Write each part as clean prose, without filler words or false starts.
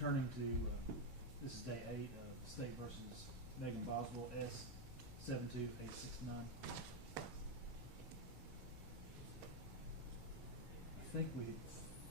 returning to, this is day 8 of State versus Megan Boswell, S 72869. I think we had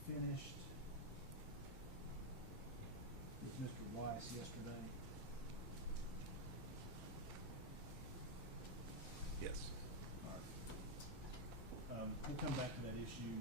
finished with Mr. Weiss yesterday. Yes. All right. We'll come back to that issue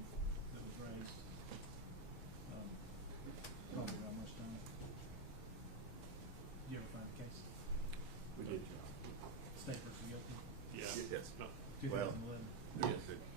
that was raised. Probably not much time. Did you ever find the case? We did. State versus Guilty? Yeah. Yes. No. 2011.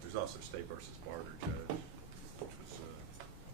There's also State versus Barter, Judge, which was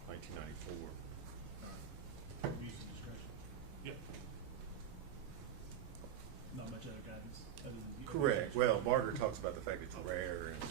1994. All right. Use of discretion. Yeah. Not much other guidance other than the Correct. Well, Barter talks about the fact it's rare, and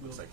We'll, it's like,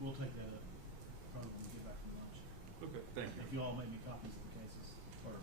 we'll take that up probably when we get back from lunch. Okay. thank If you all make me copies of the cases or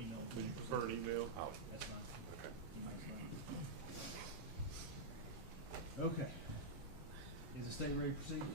email them to Would me. you prefer an email? oh, That's fine. okay. Email's fine. Okay. Is the state ready to proceed?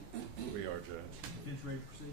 We are, Judge. Defense ready to proceed?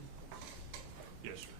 Yes, sir.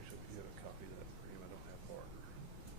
Actually, if you have a copy of that for him, I don't have Barter.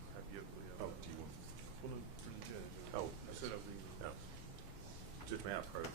I have Evelyn. Oh, do you want? Well, no, for the judge. Oh, I said over the email. No. Judge, may I approach?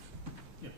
Yep.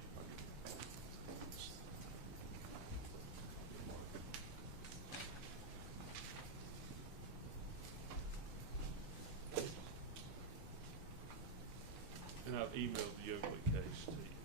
And I've emailed the Oakley case to you.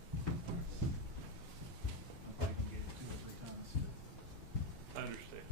I think I gave it 2 or 3 times. I understand.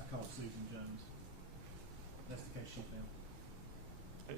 I called Susan Jones. That's the case she found. Hey,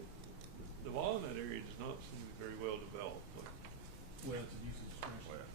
the law in that area does not seem to be very well developed. But Well, it's abuse of discretion. Well,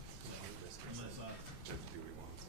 Unless I Judge Dewey wants.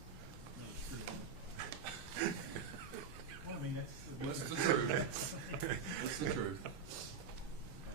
know it's true. Well, I mean, that's What's the truth? What's the truth? I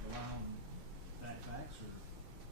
rely on bad facts or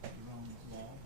the wrong law, and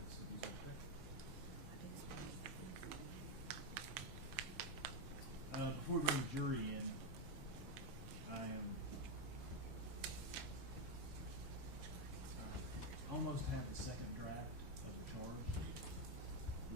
that's abuse of discretion. Before we bring the jury in, I am almost have the second draft of the charge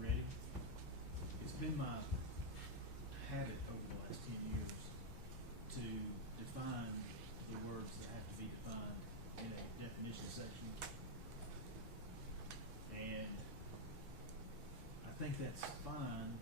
ready. It's been my habit over the last 10 years to define the words that have to be defined in a definition section. And I think that's fine.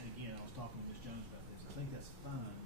And again, I was talking to Ms. Jones about this. I think that's fine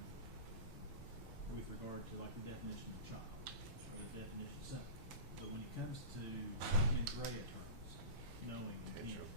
with regard to like the definition of child or the definition of something. But when it comes to mens rea terms, knowing intent,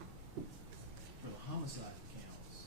for the homicide counts,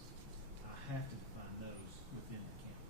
I have to define those within the count.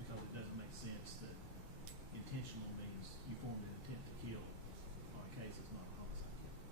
Because it doesn't make sense that intentional means you formed an intent to kill on a case that's not a homicide count.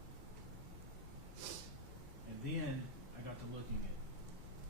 And then I got to looking at,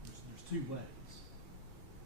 there's 2 ways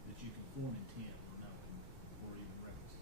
that you can form intent or knowing or even reckless.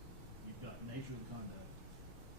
You've got nature of the conduct,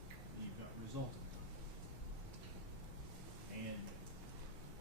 and you've got result of the conduct. And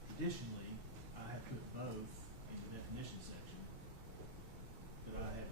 traditionally, I have put both in the definition section, but I have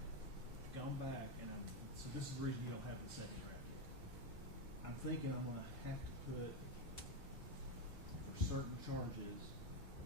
gone back and so this is the reason you don't have the second draft yet. I'm thinking I'm gonna have to put for certain charges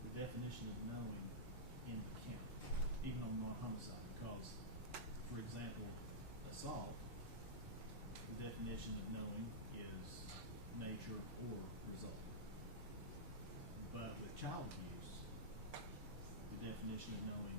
the definition of knowing in the count, even on non-homicide, because, for example, assault, the definition of knowing is nature or result. But with child abuse, the definition of knowing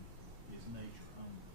is nature only,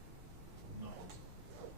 not result.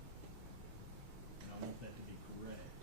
And I want that to be correct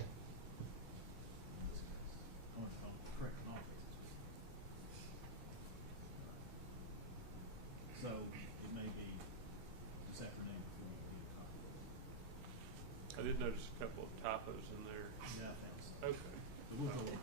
in this case. I want to correct in all cases. So it may be this afternoon before we get a copy. I did notice a couple of typos in there. Yeah, I found some. Okay. But we'll go over.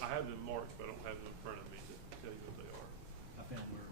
I have them marked, but I don't have them in front of me to tell you what they are. I found where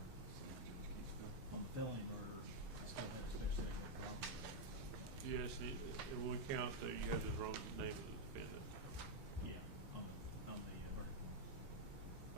on the felony murder, I still have special aggravated robbery. Yes, it will count that you have the wrong name of the defendant. Yeah, on the verdict form.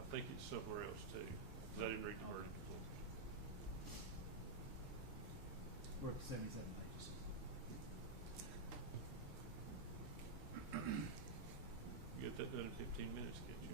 I think it's somewhere else too, because I didn't read the verdict form. We're up to 77 pages. You get that done in 15 minutes, can't you?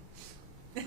Yes.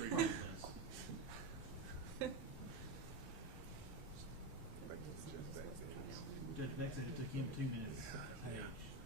2 minutes a page,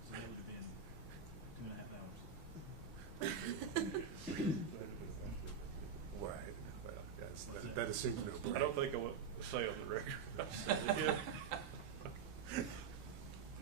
so that would have been 2.5 hours. Right. Well, that assumes no break. I don't think I want to say on the record. I said it, yeah.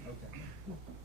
Okay.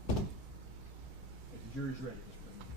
If the jury's ready, Mr. President.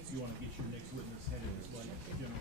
If you want to get your next witness headed this way, gentlemen.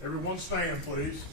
Everyone stand, please.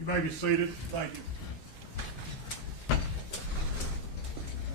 You may be seated. Thank you.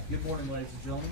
Good morning, ladies and gentlemen.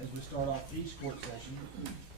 As we start off each court session,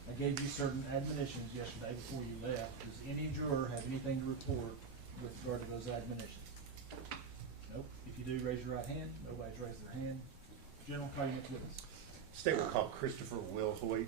I gave you certain admonitions yesterday before you left. Does any juror have anything to report with regard to those admonitions? Nope. If you do, raise your right hand. Nobody's raised their hand. General, call your next witness. State will call Christopher Will Hoyt.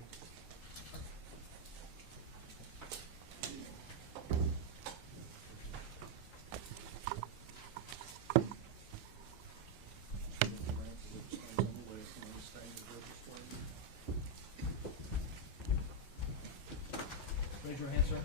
Raise your hand, sir.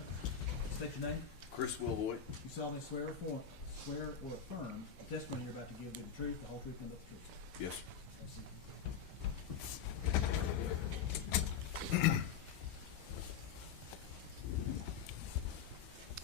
State your name. Chris Willoy. You solemnly swear or affirm the testimony you're about to give will be the truth, the whole truth, and nothing but the truth. Yes.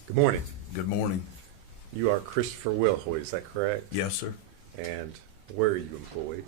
Good morning. Good morning. You are Christopher Will Hoyt, is that correct? Yes, sir. And where are you employed?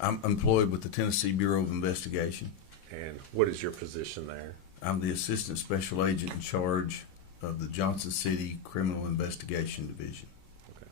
I'm employed with the Tennessee Bureau of Investigation. And what is your position there? I'm the Assistant Special Agent in charge of the Johnson City Criminal Investigation Division Okay.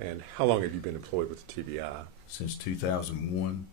And how long have you been employed with the TBI? since 2001.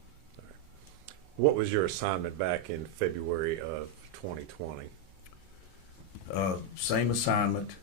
What was your assignment back in February of 2020? Same assignment.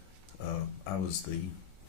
I was the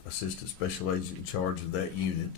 Assistant Special Agent in charge of that unit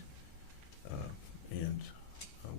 and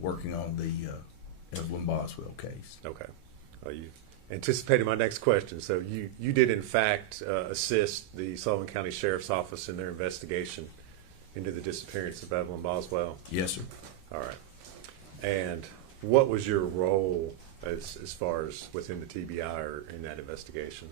working on the Evelyn Boswell case. Okay. You anticipated my next question. So you did, in fact, assist the Sullivan County Sheriff's Office in their investigation into the disappearance of Evelyn Boswell? Yes, sir. All right. And what was your role as far as within the TBI or in that investigation?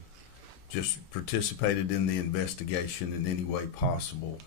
Just participated in the investigation in any way possible.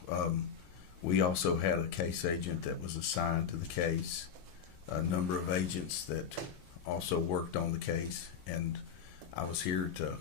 We also had a case agent that was assigned to the case, a number of agents that also worked on the case, and I was here to,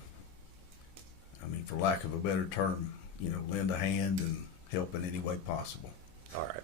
for lack of a better term, lend a hand and help in any way possible. All right.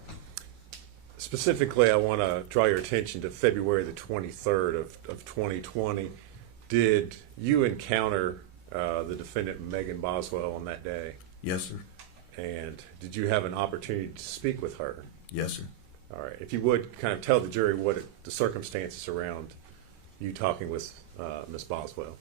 Specifically, I want to draw your attention to February the 23rd of 2020. Did you encounter the defendant, Megan Boswell, on that day? Yes, sir. And did you have an opportunity to speak with her? Yes, sir. All right. If you would kind of tell the jury what the circumstances around you talking with Miss Boswell.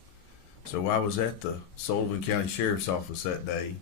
So I was at the Sullivan County Sheriff's Office that day.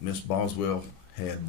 Miss Boswell had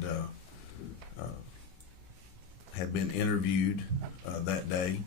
been interviewed that day,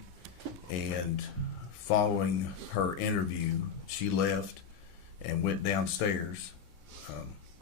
and following her interview, she left and went downstairs.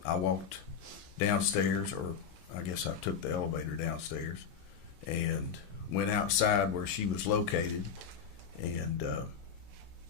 I walked downstairs, or I guess I took the elevator downstairs, and went outside where she was located, and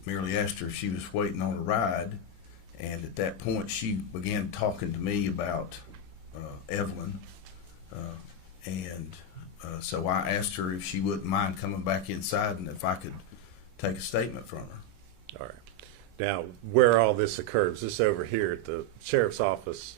merely asked her if she was waiting on a ride. And at that point, she began talking to me about Evelyn, and so I asked her if she wouldn't mind coming back inside and if I could take a statement from her. All right. Now, where all this occurred, is this over here at the Sheriff's Office?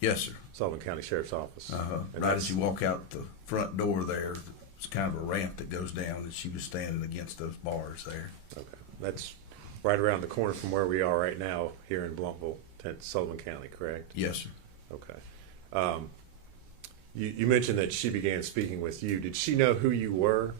Yes, sir. Sullivan County Sheriff's Office. Right as you walk out the front door there, it's kind of a ramp that goes down, and she was standing against those bars there. Okay. That's right around the corner from where we are right now here in Blumpville, Sullivan County, correct? Yes, sir. Okay. You mentioned that she began speaking with you. Did she know who you were?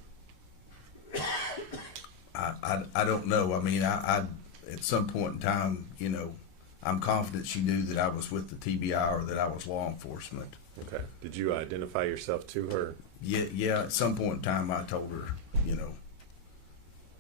I don't know. I mean, I at some point in time, you know, I'm confident she knew that I was with the TBI or that I was law enforcement. Okay. Did you identify yourself to her? Yeah. At some point in time, I told her, you know,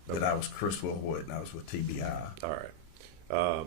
that I was Chris Hoyt and I was with TBI. All right.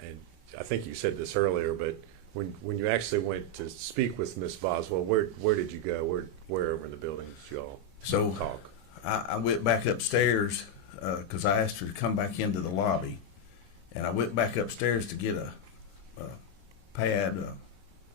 And I think you said this earlier, but when you actually went to speak with Miss Boswell, where did you go? Where over in the building did you all talk? I went back upstairs because I asked her to come back into the lobby, and I went back upstairs to get a pad, a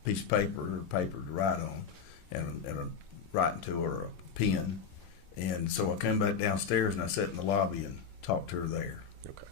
piece of paper to write on, and a writing to her, a pen. And so I came back downstairs and I sat in the lobby and talked to her there. Okay.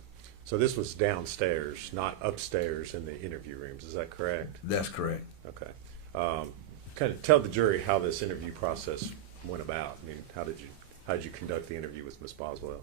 So this was downstairs, not upstairs in the interview rooms. Is that correct? That's correct. Okay. Kind of tell the jury how this interview process went about. I mean, how did you conduct the interview with Miss Boswell?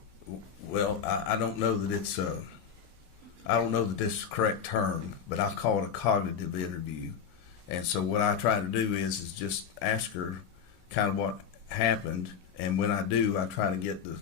Well, I don't know that it's I don't know that this is the correct term, but I call it a cognitive interview. And so what I try to do is just ask her kind of what happened, and when I do, I try to get the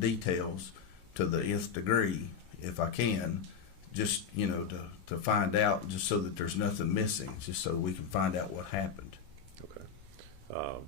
details to the nth degree if I can, just to find out, just so that there's nothing missing, just so we can find out what happened. Okay.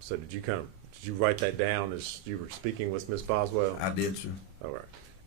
So did you write that down as you were speaking with Miss Boswell? I did, sir. All right.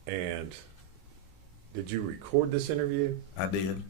And did you record this interview? I did.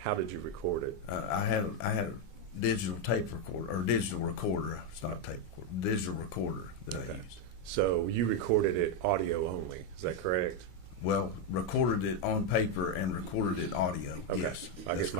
How did you record it? I had a digital tape recorder, or digital recorder. It's not a tape recorder. Digital recorder that I used. So you recorded it audio only. Is that correct? Well, recorded it on paper and recorded it audio. Okay. Yes. I guess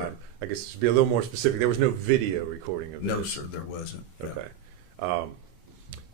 to be a little more specific, there was no video recording of this. No, sir, there wasn't. Okay.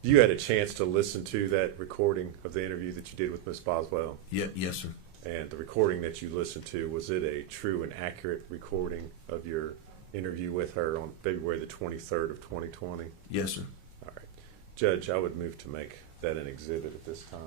You had a chance to listen to that recording of the interview that you did with Miss Boswell? Yeah, yes, sir. And the recording that you listened to, was it a true and accurate recording of your interview with her on February the 23rd of 2020? Yes, sir. All right. Judge, I would move to make that an exhibit at this time.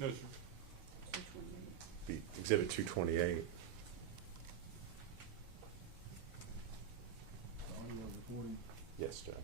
No, sir. Be Exhibit 228. Audio recording. Yes, Judge.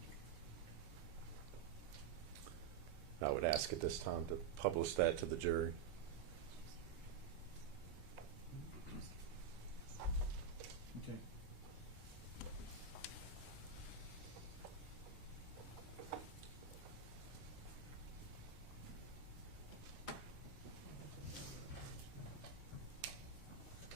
I would ask at this time to publish that to the jury. Okay.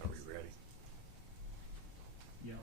Are we ready? Yeah.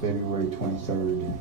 February 23rd,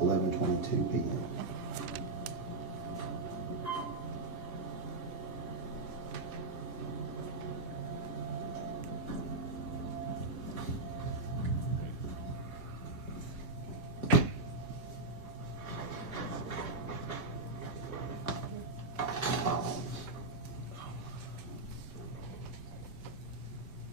11:22 p.m.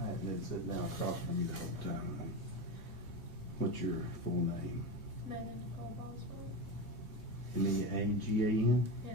I have been sitting down across from you the whole time. What's your full name? Megan Boswell. Megan? Yeah.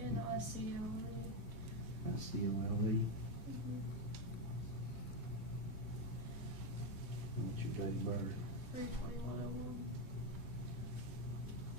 N-I-C-O-L-E. I-C-O-L-E? What's your date of birth? 3/21/01.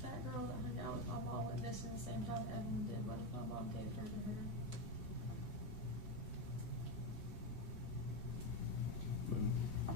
That girl that hung out with my mom went missing the same time Evelyn did. What if my mom gave her to her?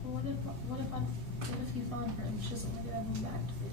Well, what if you find her and she doesn't want to give Evelyn back to me?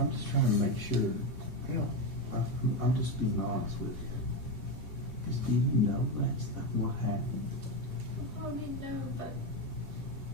I'm just trying to make sure. I'm just being honest with you. Because do you know that's what happened? Well, I mean, no, but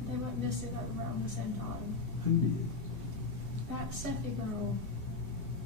they went missing like around the same time. Who did? That Steffi girl,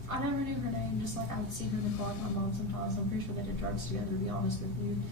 I never knew her name, just like I would see her in the car with my mom sometimes. I'm pretty sure they did drugs together, to be honest with you.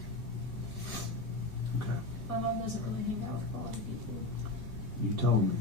Okay. My mom doesn't really hang out with quality people. You told me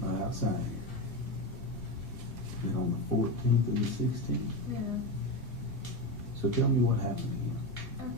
right outside here that on the 14th and the 16th. Yeah. So tell me what happened again.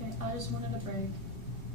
Okay, I just wanted a break.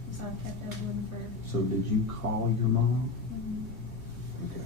Because I kept Evelyn for. So did you call your mom? Mm-hmm. Okay.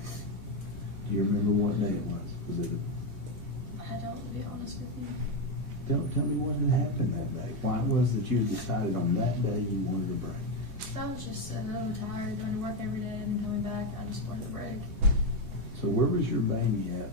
Do you remember what day it was? Was it I don't, to be honest with you. Tell me what had happened that day. Why it was that you decided on that day you wanted a break? I was just so tired, going to work every day and coming back. I just wanted a break. So where was your baby at?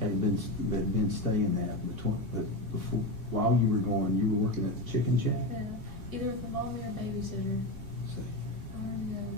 Had been staying at before while you were going? You were working at the chicken shack. Yeah, either with a mommy or babysitter. See, I don't know.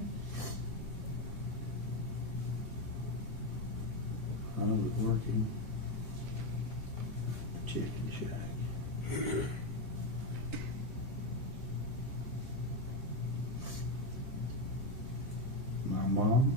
I was working at the chicken shack. My mom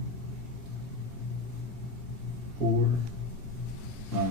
or my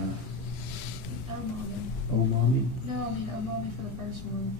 Oh, mommy. old mommy. No, I mean, oh, mommy for the first one.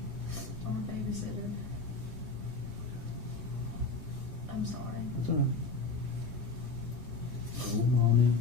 I'm a babysitter. I'm sorry. That's all right. Old mommy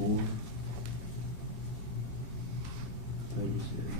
or babysitter.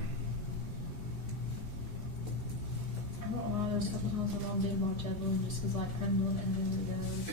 I won't lie, there's a couple times my mom did watch Evelyn just because, like, I couldn't let Evelyn go.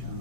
Child.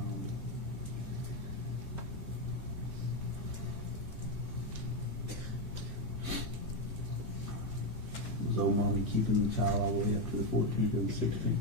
Was old mommy keeping the child all the way up to the 14th and the 16th?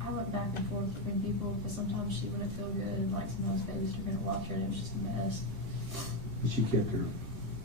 I went back and forth between people because sometimes she wouldn't feel good, and like sometimes babies are gonna watch her, and it was just a mess. But she kept her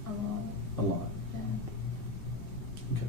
A lot. a lot. Yeah. Okay.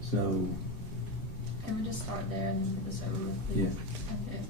So, Can we just start there and then get this over with, please? Okay.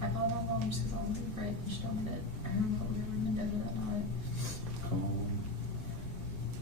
I called my mom just because I wanted a break, and she told me that I heard what we were gonna do that night. call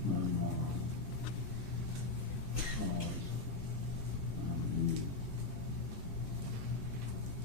my mom. Cause I need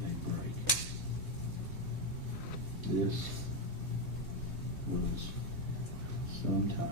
a break. This was sometime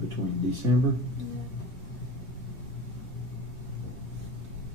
between December Yeah.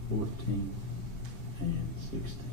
14 and 16.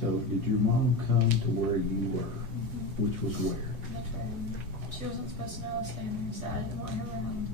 So did your mom come to where you were, Mm-hmm. which was where? That's right. She wasn't supposed to know I was staying there, so I didn't want her around.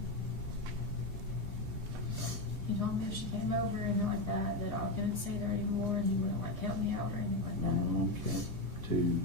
He told me if she came over and like that I couldn't stay there anymore, and he wouldn't like help me out or anything like My that. mom came to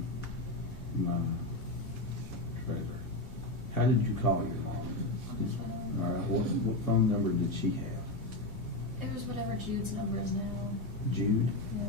my trailer. How did you call your mom? On the phone. All right, what phone number did she have? It was whatever Jude's number is now. Jude? Yeah.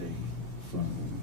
A phone.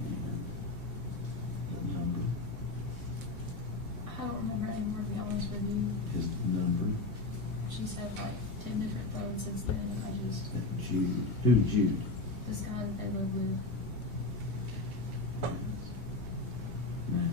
And the number, I don't remember anymore, to be honest with you. his number, She's had like 10 different phones since then, and I just, Jude. Who's Jude? this guy that they live with. Now,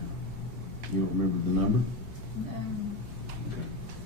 you don't remember the number? Okay.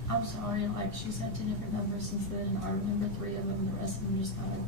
I'm sorry, like, she's had 10 different numbers since then, and I remember 3 of them, the rest of them just kind of,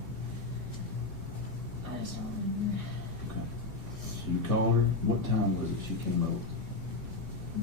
I just don't remember. Okay. So you called her, what time was it she came over?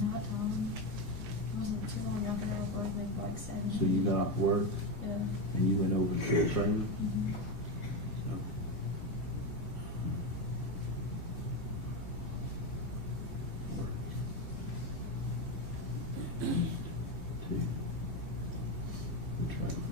Not Tom. It wasn't too long after I was working, maybe like 7. So you got off work Yeah. and you went over to the trailer? Mm-hmm. So, work. To the trailer.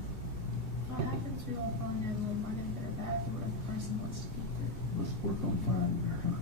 What happens if we don't find her? Am I gonna get her back, or if the person wants to keep her? Let's work on finding her, huh?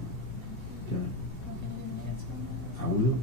Okay. How can you give me an answer on that? I will.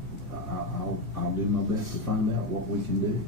I'll do my best to find out what we can do.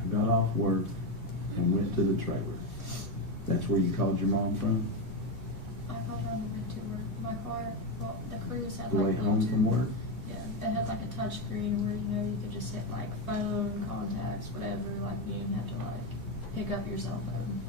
I got off work and went to the trailer. That's where you called your mom from? I called her on the way to work. My car, well, the cruise had The way like home from work? Yeah, it had like a touch screen where, you know, you could just hit like phone, contacts, whatever, like you didn't have to like pick up your cell phone.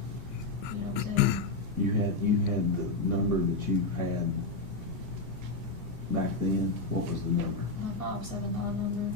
You know what I'm saying? You had the number that you had back then. What was the number? My 579 number.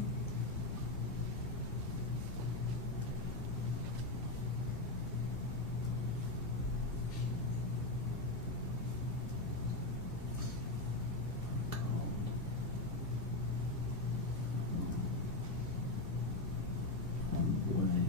On the way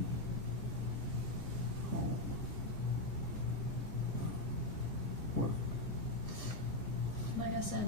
home. What? Like I said,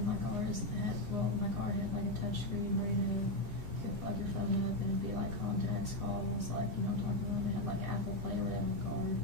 touchscreen where, you know, you could plug your phone up and it'd be like contacts, calls, like, you know what I'm talking about? They had like Apple Play or whatever on the card.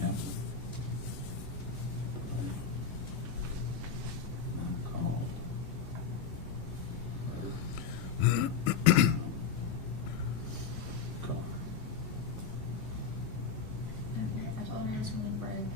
Counsel? I'm called. Car. Okay, I told her this one to break.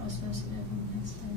I was supposed to get it the next day.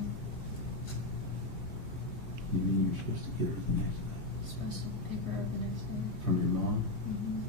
You mean you're supposed to get her the next day? Supposed to pick her up the next day. From your mom? Mm-hmm.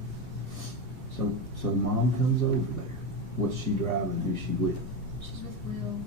So mom comes over there. What's she driving? Who's she with? She's with Will.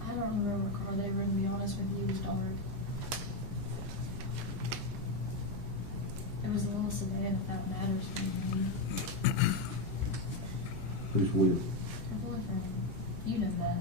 I don't remember what car they were in, to be honest with you. It was dark. It was a little sedan, if that matters for me. Who's Will? Her boyfriend. You know that.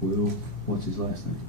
Will, what's his last name?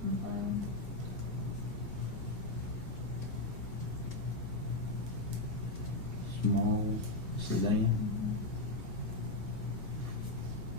Small sedan? Mm-hmm.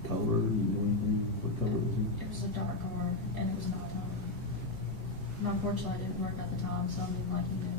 Color, you know anything? What color was It was a dark car, and it was not on. My porch light didn't work at the time, so I mean, like, you know.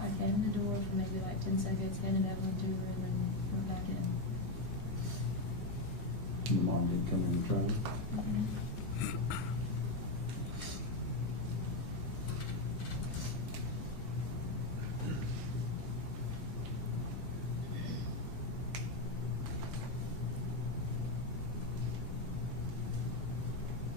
I came in the door for maybe like 10 seconds, handed Evelyn to her, and then went back in. Your mom didn't come in the trailer? Mm-hmm.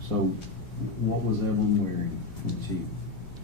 So what was Evelyn wearing when she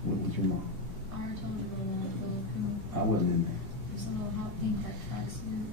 went with your mom? I already told you about that little Puma. I wasn't in there. It was a little hot pink tracksuit,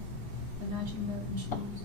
the matching boat and shoes.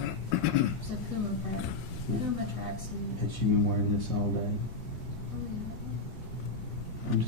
It was a Puma print. Puma tracksuit. Had she been wearing this all day? Oh yeah. I'm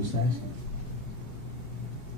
just asking.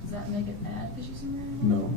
Does that make it bad because she's wearing it? No,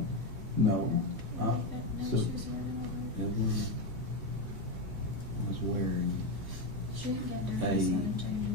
no. No, So she was wearing it all day. Evelyn was wearing She didn't get dirty, so I didn't change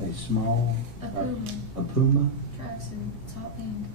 her. a small. A Puma. A Puma? Tracksuit. It's hot pink.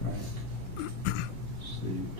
Track suit.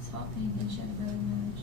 It's hot pink and she had a belly match.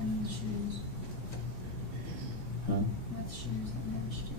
And the shoes. Huh? With shoes that matched too.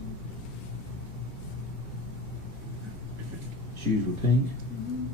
Shoes were pink? Mm-hmm.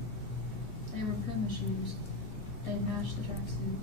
They were Puma shoes. They matched the tracksuit.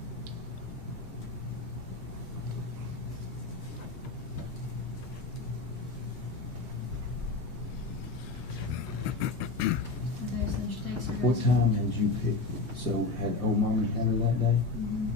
Okay, so she takes her. What time had you picked? So had old mommy had her that day? Mm-hmm.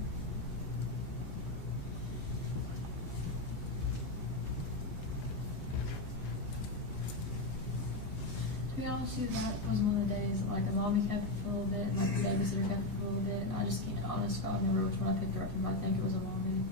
To be honest with you, that was one of the days, like, the mommy kept it for a little bit, and like, the babysitter kept it for a little bit, and I just can't, honest God, remember which one I picked her up from, but I think it was a mommy.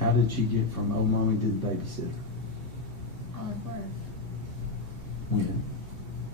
How did she get from old mommy to the babysitter? I left work. When?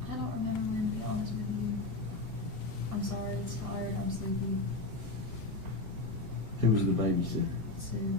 I don't remember when, to be honest with you. I'm sorry, it's tired, I'm sleepy. Who was the babysitter? Sue.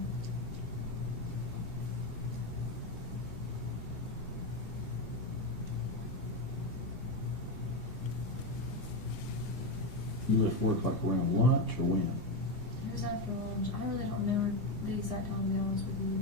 You left work like around lunch or when? It was after lunch. I really don't remember the exact time, to be honest with you.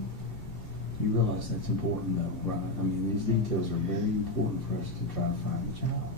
You realize that's important though, right? I mean, these details are very important for us to try to find the child.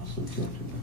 Also tell you,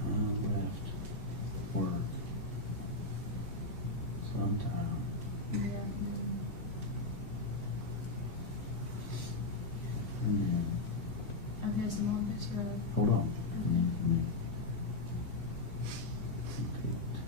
I left work sometime. Yeah. And then, Okay, so mom picks her up. hold on. Okay. Picked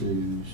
Sue's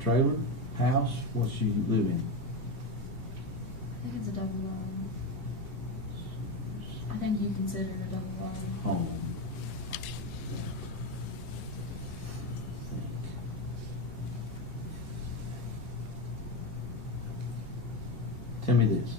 trailer, house, what's she live in? I think it's a double wide. I think you consider it a double wide. Home. Tell me this.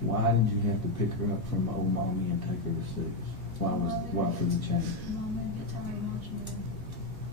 Why did you have to pick her up from old mommy and take her to Sue's? Why for the change? Mom may get tired of watching her.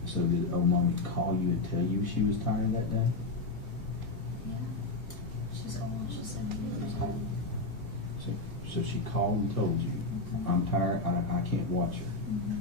So did old mommy call you and tell you she was tired that day? Yeah. She's old. She's 70 years old. So she called and told you, I'm tired, I can't watch her. Mm-hmm.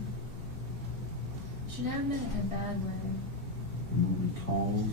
She never meant it in a bad way. And mommy called.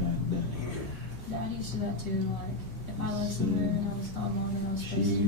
That day. Dad used to do that too, like, if I left somewhere and I was gone long and I was supposed She to.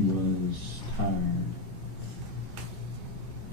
was tired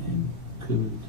and could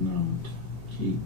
not keep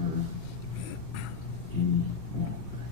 her any longer.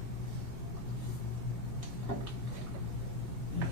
That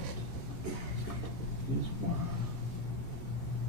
is why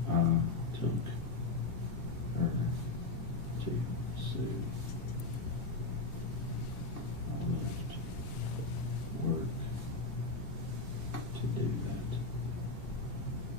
I took her to Sue. I left work to do that.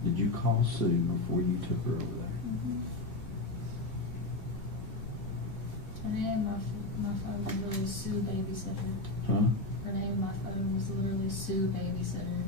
Did you call Sue before you took her over there? Mm-hmm. Her name, my phone was literally Sue Babysitter. Huh? Her name, my phone was literally Sue Babysitter.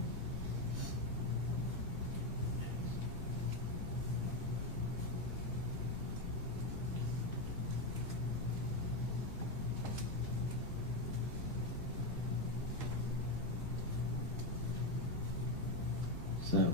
So,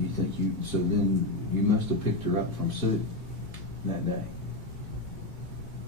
you think so then you must have picked her up from Sue that day.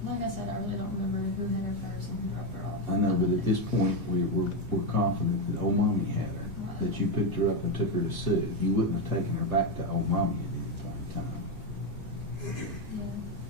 Like I said, I really don't remember who hit her first and who dropped her off. I know, but at this point, we're confident that old mommy had her, that you picked her up and took her to Sue. You wouldn't have taken her back to old mommy at any point in time.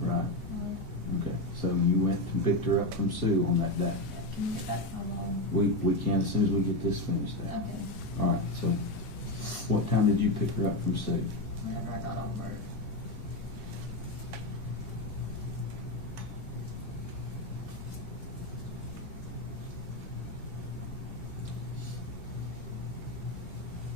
Yeah. Right? Okay, so you went and picked her up from Sue on that day. Can you get back how long? We can as soon as we get this finished out. Okay. All right, so what time did you pick her up from Sue? Whenever I got off work.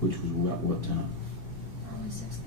Which was about what time? Probably 6:30.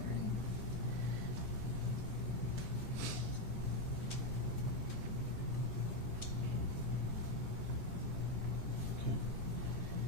Okay.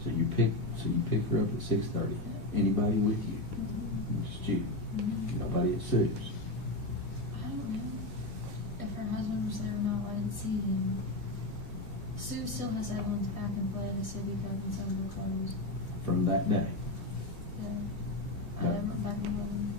So you pick her up at 6:30. Anybody with you? Mm-hmm. Just you. Mm-hmm. Nobody at Sue's. I don't know if her husband was there or not. I didn't see him. Sue still has Evelyn's pack and play to City Cup and some of her clothes. From that day. Yeah. I Yeah. never went back in home.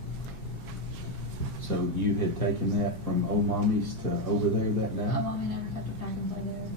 So you had taken that from old mommy's to over there that day? My mommy never kept a pack and play there.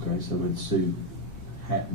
Okay, so did Sue have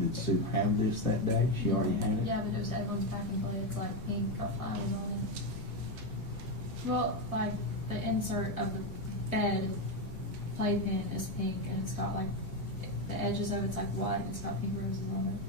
this that day? She already had it? Yeah, but it was Evelyn's pack and play. It's like pink, got flowers on it. Well, like the insert of the bed playpen is pink, and it's got like the edges of it's like white, and it's got pink roses on it.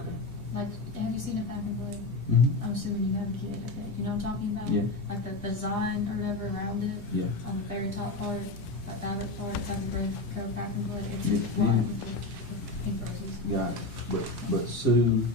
Okay. Like, have you seen a pack and play? Mm-hmm. I'm assuming you have a kid. Okay, you know what I'm talking about? Yeah. Like the design or whatever around it. Yeah. On the very top part, that fabric part, it's like a gray coat pack and play. It's Yeah, white yeah. with pink roses. Got it. But Sue,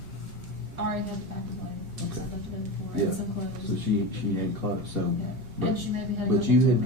I already had the pack and play. Okay. So I left it there before. yeah, And some clothes. so she had clothes, so. Yeah. But, And she maybe had a but couple you had toys.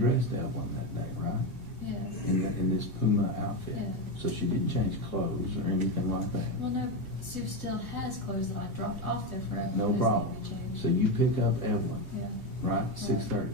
dressed Evelyn that day, right? Yeah. In this Puma outfit. Yeah. So she didn't change clothes or anything like that? Well, no, Sue still has clothes that I dropped off there forever. No problem. So you pick up Evelyn, Yeah. right? 6:30.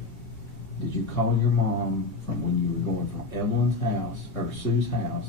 Did you call your mom from when you were going from Evelyn's house or Sue's house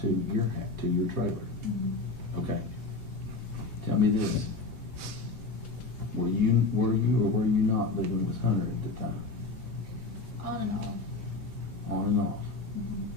to your trailer? Mm-hmm. Okay. Tell me this. Were you or were you not living with Hunter at the time? On and off. On and off. Mm-hmm.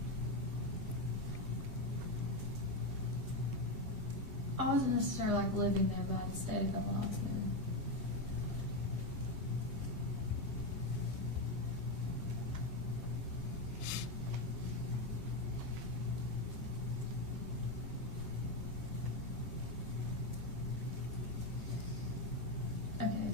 I wasn't necessarily like living there, but I stayed a couple nights there.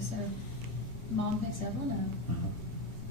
so mom picks Evelyn up. Uh-huh.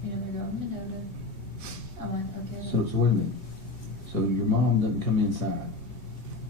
You know, they're going to Mendota. I'm like, okay. So wait a minute. So your mom doesn't come inside.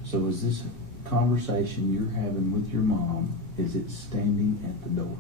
So is this conversation you're having with your mom, is it standing at the door?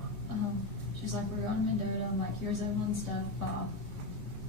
She's like, we're going to Mendota. I'm like, here's Evelyn's stuff, bye.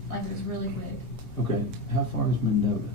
Like, it was really quick. Okay, how far is Mendota?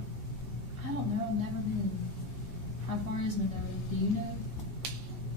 I don't know, I've never been. How far is Mendota? Do you know?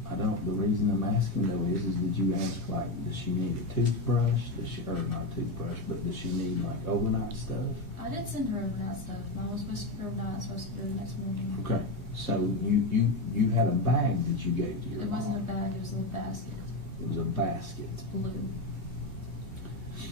I don't, the reason I'm asking though is did you ask like, does she need a toothbrush? Does she, or not a toothbrush, but does she need like overnight stuff? I did send her overnight stuff. Mom was supposed to go overnight, supposed to go the next morning. Okay, so you had a bag that you gave to your It mom? wasn't a bag, it was a little basket. It was a basket. It's blue.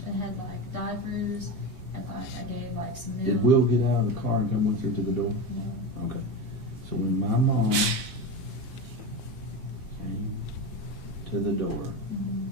It had like diapers, and like I gave like some milk. Did Will get out of the car and come with her to the door? No. Okay, so when my mom came to the door, Mhm.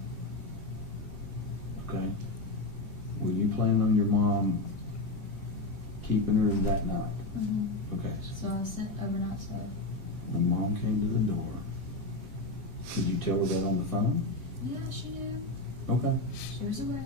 okay, were you planning on your mom keeping her that night? Mhm. Okay, So I sent overnight stuff. when mom came to the door, did you tell her that on the phone? Yeah, she knew. Okay. She was aware.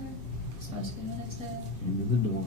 Supposed to be the next day. Into the door,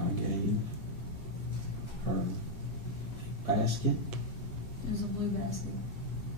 I gave her basket It was a blue basket.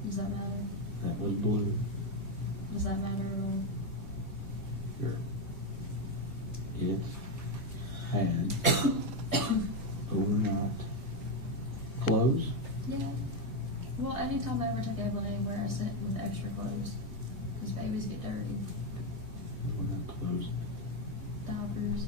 Does that matter? that was blue. Does that matter at all? Here. It had overnight clothes. Yeah. Well, anytime I ever took Evelyn anywhere, I sent with extra clothes. Because babies get dirty. Overnight clothes Diapers,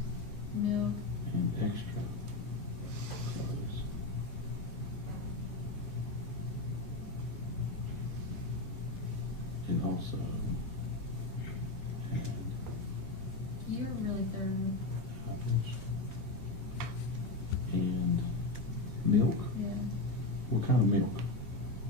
milk. and extra clothes. It also had You're really thorough. apples and milk. Yeah. What kind of milk?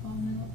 All milk.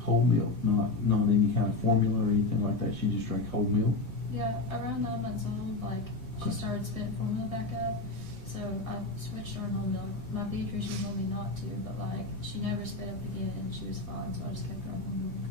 Whole milk, not any kind of formula or anything like that. She just drank whole milk. Yeah, around 9 months old, like, she Okay. started spitting formula back up. So I switched her on whole milk. My pediatrician told me not to, but like, she never spit up again and she was fine, so I just kept her on whole milk.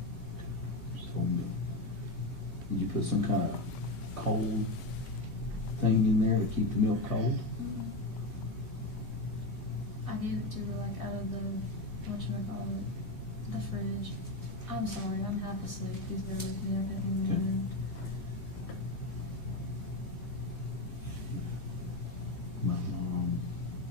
Just whole milk. Did you put some kind of cold thing in there to keep the milk cold? I gave it to her like out of the, whatchamacallit, the fridge. I'm sorry, I'm half asleep. Please bear with me. I've been in the Okay. room. My mom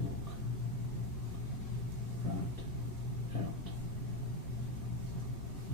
milk right out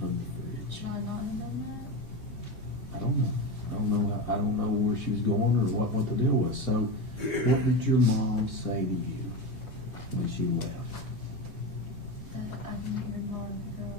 of the fridge. Should I not have done that? I don't know. I don't know where she was going or what the deal was. So, what did your mom say to you when she left? That I can get her mom to pick her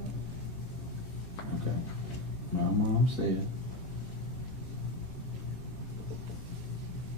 up. Okay. My mom said,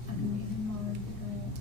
I can get her mom to pick her up.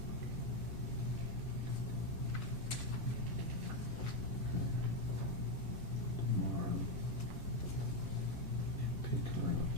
tomorrow and pick her up.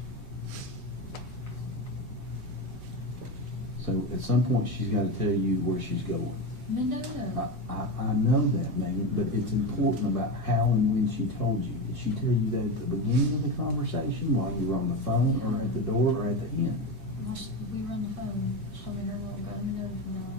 So at some point she's got to tell you where she's going. Mendota. I know that, Megan, but it's important about how and when she told you. Did she tell you that at the beginning of the conversation while you were on the phone or at the door or at the end? Well, we were on the phone. She told me her little go to Mendota for now.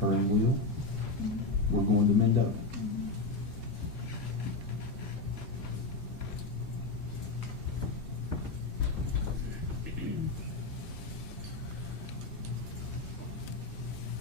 Her and Will, Mhm. we're going to Mendota. Mhm.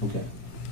Okay.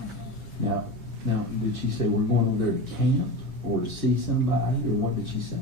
Okay. Now, did she say we're going over there to camp or to see somebody, or what did she say?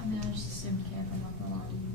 I mean, I just assumed camp, I'm not gonna lie to you.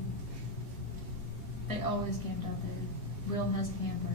They always camped out there. Will has a camper.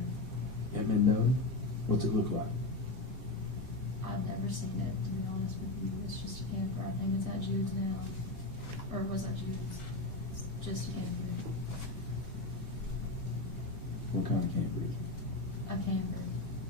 At Mendota? What's it look like? I've never seen it, to be honest with you. It's just a camper. I think it's at Jude's now. Or was that Jude's? It's just a camper. What kind of camper is it? A camper.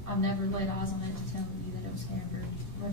I've never laid eyes on it to tell you that it was camper.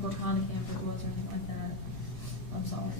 like what kind of camper it was or anything like that. I'm sorry.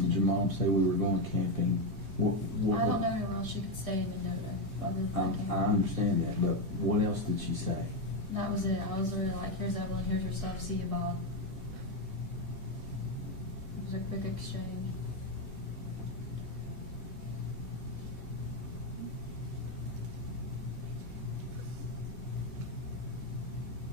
Did your mom say we were going camping? I don't know anywhere else she could stay in Mendota other than that I camper. understand that, but what else did she say? That was it. I was literally like, here's Evelyn, here's your stuff, see you, Bob. It was a quick exchange.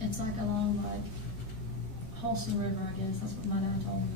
It's like along like Holston River, I guess. That's what my dad told me.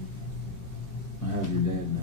How did your dad know?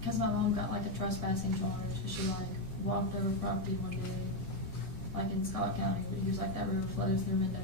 Because my mom got like a trespassing charge. She like walked over property one day, like in Scott County. But he was like, that river flows through Mendota.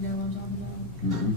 You know what I'm talking about? Mm-hmm.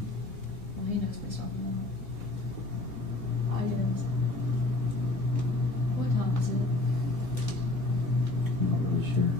Well, he knows what he's talking about. I guess. What time is it? I'm not really sure.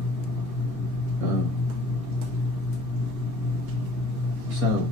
So,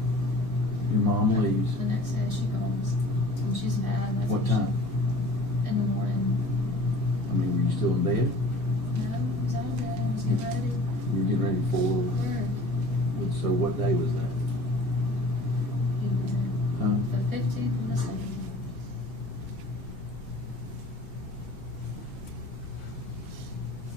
your mom leaves. The next day she comes. And she's mad. Like, What time? In the morning. I mean, were you still in bed? No, I was out of bed. I was getting ready. You were getting ready for. Where? So, what day was that? Huh? The 15th and the 2nd.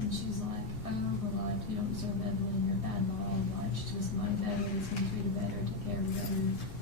And she's like, oh, well, like, you don't deserve Evelyn, you're a bad mom. Like, she's just money better, it's gonna treat you better, take care of you better.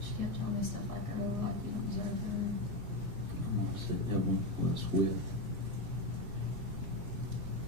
She kept telling me stuff like, oh, like, you don't deserve her. Your mom said Evelyn was with.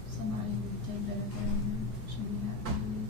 Somebody who would take better care of her, she'd be happy with.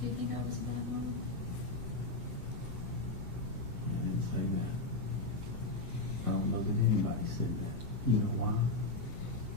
Do you think I was a bad mom? I didn't say that. I don't know that anybody said that. You know why?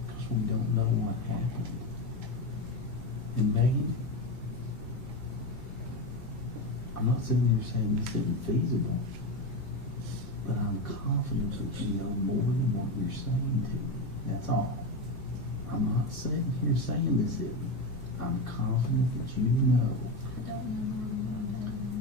Because we don't know what happened. And Megan, I'm not sitting here saying this isn't feasible, but I'm confident that you know more than what you're saying to me. That's all. I'm not sitting here saying this isn't. I'm confident that you know I don't know more than what I'm telling you.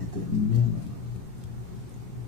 at the minimum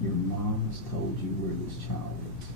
your mom has told you where this child is.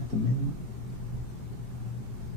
At the minimum.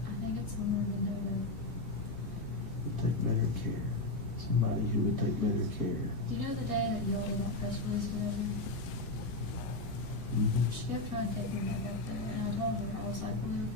I think it's somewhere in Mendota. Would take better care. Somebody who would take better care. Do you know the day that you all that press release together? Mm-hmm. She kept trying to take me back up there, and I told her, I was like, look,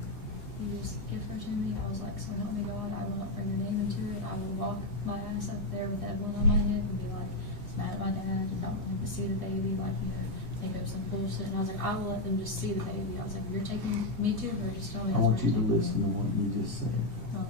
you just give her to me. I was like, so help me God, I will not bring your name into it. I will walk my ass up there with Evelyn on my head and be like, it's mad at my dad and don't want him to see the baby, like, you know, think of some bullshit. And I was like, I will let them just see the baby. I was like, you're taking me to her, just tell me. I want you to listen to what you just said. Oh,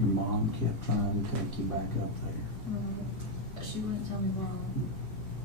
Your mom kept trying to take you back up there. but she wouldn't tell me why.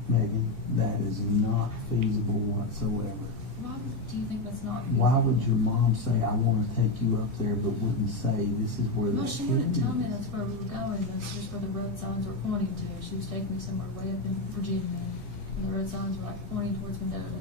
Megan, that is not feasible whatsoever. Why do you think that's not? Why would your mom say, I want to take you up there, but wouldn't say, this is where Well, that she kid wouldn't tell me is? that's where we were going. That's just where the road signs were pointing to. She was taking me somewhere way up in Virginia, and the road signs were like pointing towards Mendota.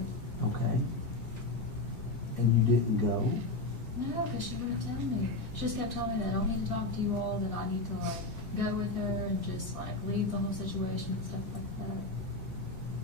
Okay. And you didn't go? No, because she wouldn't tell me. She just kept telling me that I don't need to talk to you all, that I need to like go with her and just like leave the whole situation and stuff like that.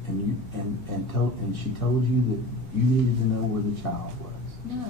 And she told you that you needed to know where the child was. No,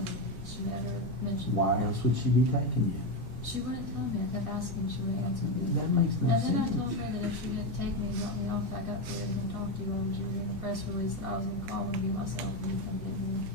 she never mentioned. Why else would she be taking you? She wouldn't tell me. I kept asking, she wouldn't answer me. That makes no And then I sense. told her that if she didn't take me, drop me off back up there and talk to you, I was reading a press release that I was gonna call and get myself and you come get me.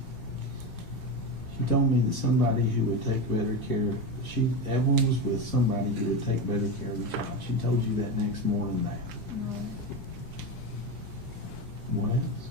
She told me that somebody who would take better care, Evelyn was with somebody who would take better care of the child. She told you that next morning that. No, What else?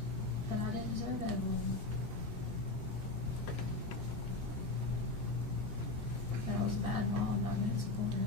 that I didn't deserve Evelyn. That I was a bad mom, not gonna support her.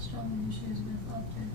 She told me who she was with loved her.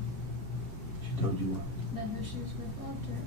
She told you what? That who she was with loved her.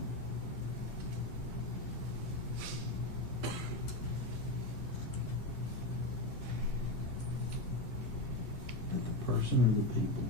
That the person or the people?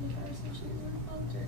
The person she was with loved her.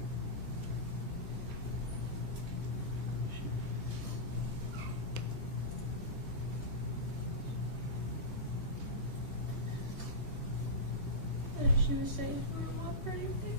And if she was saying for a walk or anything.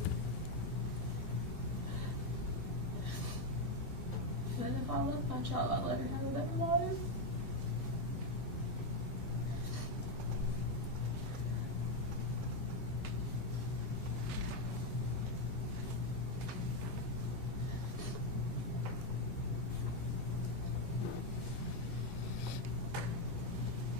Then if I left my child, I'd let her have a better life.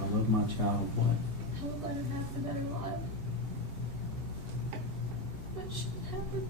I love my child, what? I would let her have a better life. But she didn't have it.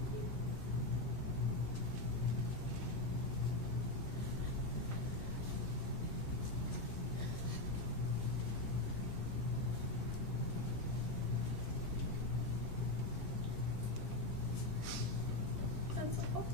That's all.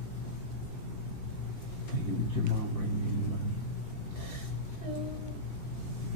Megan, did your mom bring you any money?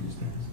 Just ask.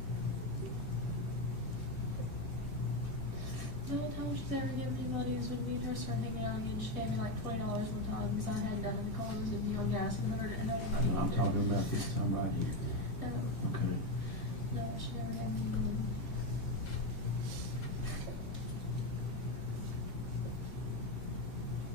The only time she's ever given me money is when me and her started hanging out again. She gave me like $20 one time because I had done in the car was with you on gas and her and everybody. No, I'm talking about this time right here. No, Okay. no, she never gave me money.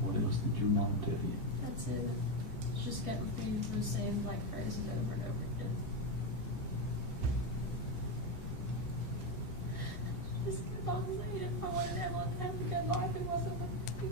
What else did your mom tell you? That's it. She just kept repeating those same like phrases over and over again. She just kept on saying if I wanted Evelyn to have a good life, it wasn't with me.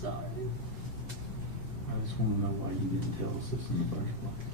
Sorry. I just want to know why you didn't tell us this in the first place.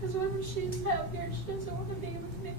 Because whenever she's happier, she doesn't want to be with me.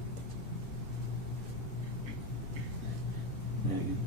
Megan,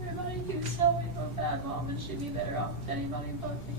Everybody keeps telling me I'm a bad mom and she'd be better off with anybody but me.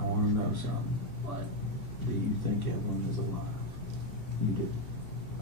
I want to know something. What? Do you think Evelyn is alive? You do.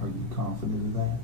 Are you confident of that?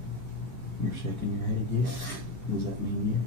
You're shaking your head yes. Does that mean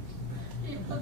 yes? Yeah.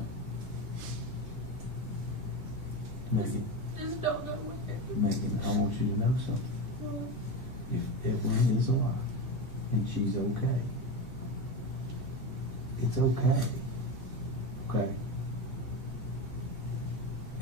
Megan, Just don't know where. Megan, I want you to know something. Well, If Evelyn is alive and she's okay, it's okay. Okay?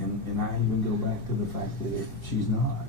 And I even go back to the fact that if she's not,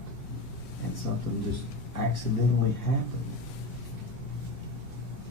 and something just accidentally happened,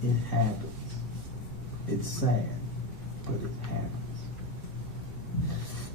it happens. It's sad, but it happens.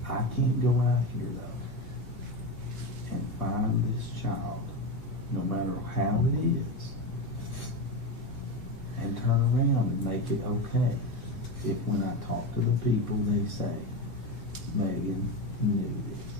I can't go out here though and find this child, no matter how it is, and turn around and make it okay if when I talk to the people they say, Megan knew this.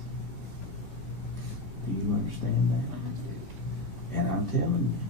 Do you understand that? I do. And I'm telling you,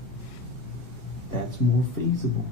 that's more feasible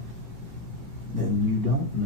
than you don't know.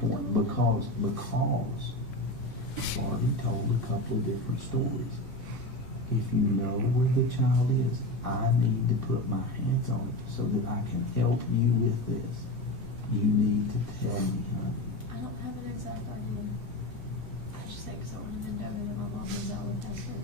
point, because Marty told a couple of different stories. If you know where the child is, I need to put my hands on it so that I can help you with this. You need to tell me, honey. I don't have an exact idea. I just think so when I've been down there, my mom was out with that too.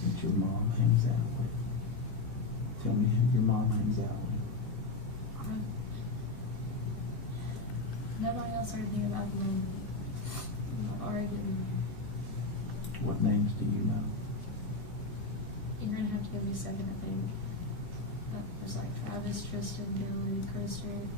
That your mom hangs out with. Tell me who your mom hangs out with. Nobody else heard anything about them. Arguing. What names do you know? You're gonna have to give me a second, I think. But there's like Travis, Tristan, Billy, Christian.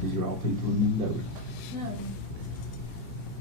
These are all people in Mendoza. No.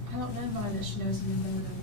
I don't know anybody that she knows in Mendoza.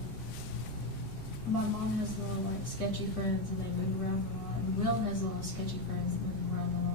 My mom has a lot of like sketchy friends and they move around a lot. And Will has a lot of sketchy friends that move around a lot.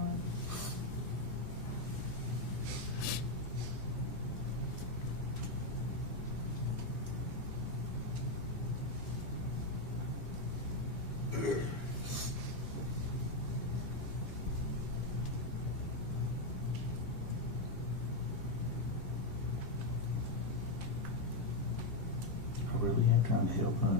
I really am trying to help, honey.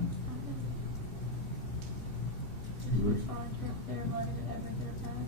If you find her up there, might ever get her back.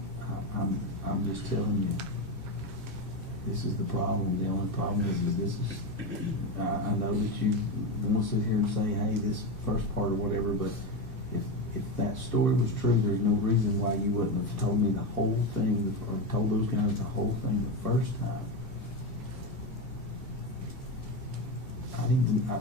I'm just telling you. This is the problem. The only problem is this is, I know that you want to sit here and say, hey, this first part or whatever, but if that story was true, there's no reason why you wouldn't have told me the whole thing, or told those guys the whole thing the first time.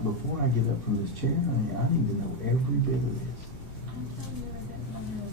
Before I get up from this chair, I need to know every bit of this. I'm telling you everything I know.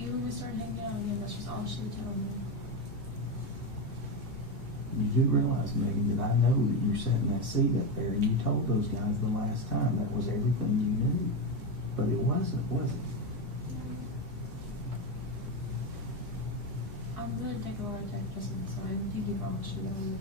Even when we started hanging out again, that's just all she would tell me. You do realize, Megan, that I know that you sat in that seat up there and you told those guys the last time that was everything you knew. But it wasn't, was it? I'm going to take a lot of text so I think you promised you that I would.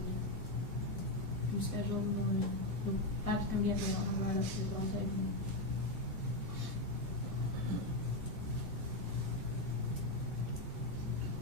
You schedule in the morning. You'll have to come get me. I'll come right up to you, but I'll take you.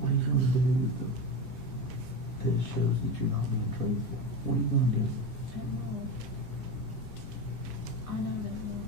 What are you going to do with them? This shows that you're not being truthful. What are you going to do? I know. I know that you will.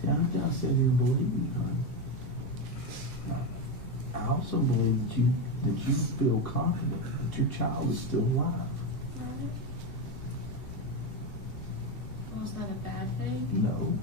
See, I've got to sit here and believe you, honey. I also believe that you feel confident that your child is still alive. Right? Well, is that a bad thing? No.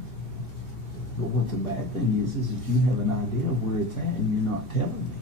But what the bad thing is if you have an idea of where it's at and you're not telling me.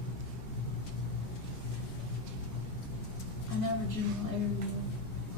I know a general area.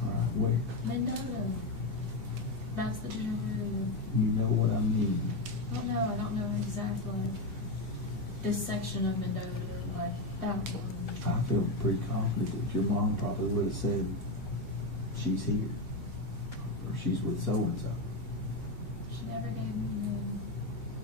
All right, where? Mendoza. That's the general area. You know what I mean. I don't know exactly this section of Mendoza, like that one. I feel pretty confident that your mom probably would have said she's here or she's with so-and-so. She never gave me a name.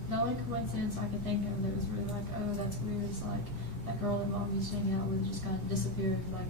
The only coincidence I could think of that was really like, oh, that's weird, is like that girl that mom used to hang out with just kind of disappeared, like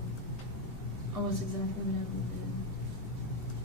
almost exactly when Evelyn did.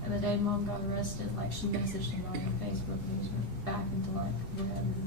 And the day mom got arrested, like she messaged him on Facebook and he was back into like whatever.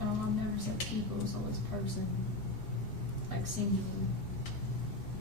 Mom never said people, it was always person. Like singular.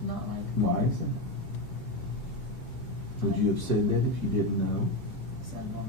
Not like. Why is that? Would you have said that if you didn't know? Said what?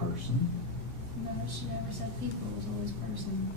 Person? No, she never said people, it was always person.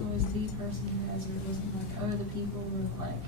It was always the person who has her. It wasn't like, oh, the people were like,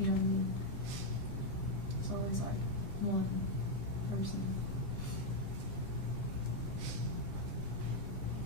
you know what I mean? It's always like one person.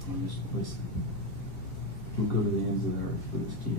Well, just listen. We'll go to the ends of the earth for this kid.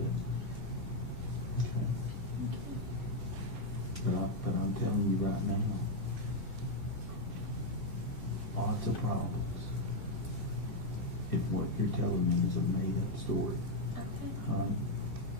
Okay? Okay. But I'm telling you right now, lots of problems if what you're telling me is a made-up story. Okay.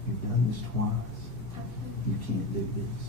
You've done this twice. Okay. You can't do this.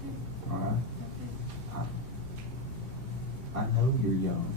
Okay. All right? Okay. I know you're young,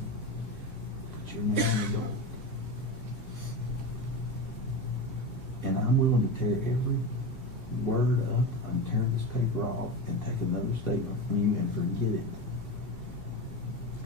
but you're now an adult. And I'm willing to tear every word up and tear this paper off and take another statement from you and forget it.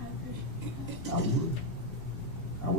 I appreciate it.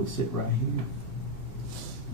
would sit right here.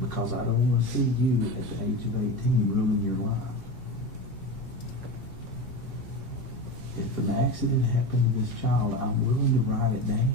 Because I don't wanna see you at the age of 18 ruin your life. If an accident happened to this child, I'm willing to write it down.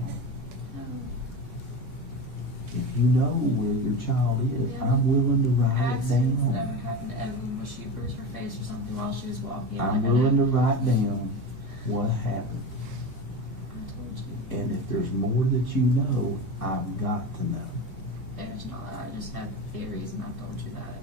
If you know where your child is, Yeah. I'm willing to write it Accidents down. never happened to Evelyn where she bruised her face or something while she was walking. I'm Like, I willing to know- write down what happened. I told you. And if there's more that you know, I've got to know. There's not. I just have theories, and I told you that.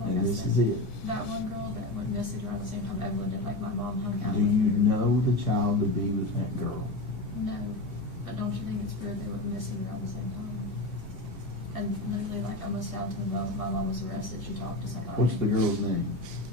Like And I this said, is it. That one girl that went missing around the same time Evelyn did, like my mom hung out Do with you her. know the child to be with that girl? No, but don't you think it's weird they went missing around the same time? And literally, like almost down to the moment my mom was arrested, she talked to somebody. What's the girl's name?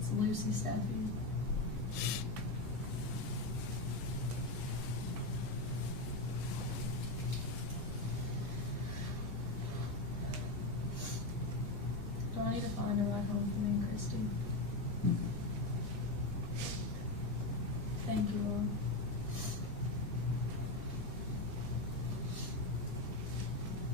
It's Lucy Staffy. Do I need to find a ride home for me and Christy? Thank you, Lord.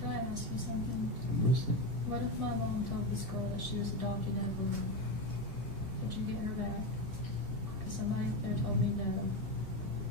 Can I ask you something? Listen, What if my mom told this girl that she was adopted Evelyn? Would you get her back? Because somebody there told me no.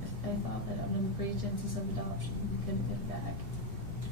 If they thought that under the pretenses of adoption, you couldn't get her back.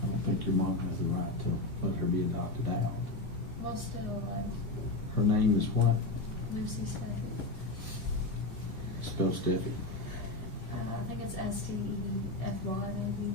I don't think your mom has the right to let her be adopted out. Well, still, like, Her name is what? Lucy Stafford. Spell Steffi. I think it's Stefy, maybe.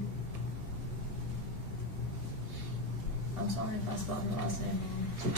I'm sorry if I spelled her last name wrong.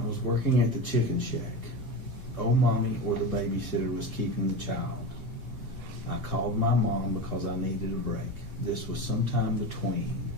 I was working at the chicken shack. Oh, mommy or the babysitter was keeping the child. I called my mom because I needed a break. This was sometime between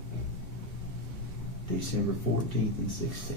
December 14th and 16th.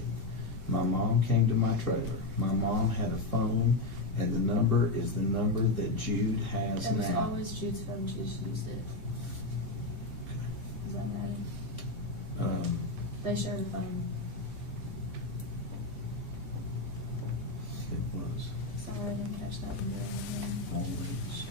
My mom came to my trailer. My mom had a phone, and the number is the number that Jude has It was now. always Jude's phone, she just used it. Does that matter? They shared a phone. It was Sorry, I didn't catch that one. always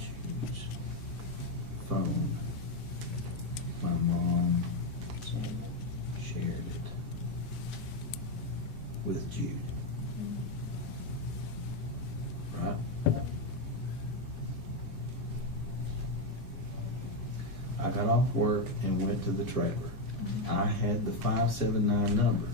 Jude's phone. My mom shared it with Jude. Right? I got off work and went to the trailer. I had the 579 number.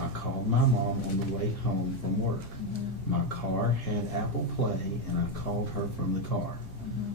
I called my mom on the way home from work. My car had Apple Play, and I called her from the car.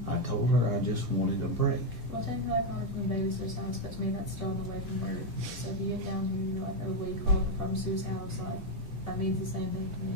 I told her I just wanted a break. Well, technically I called her from the babysitter's house, but to me that's still on the way from work. So if you get down here and you're like, oh, well, you called her from Sue's house, like, that means the same thing to me.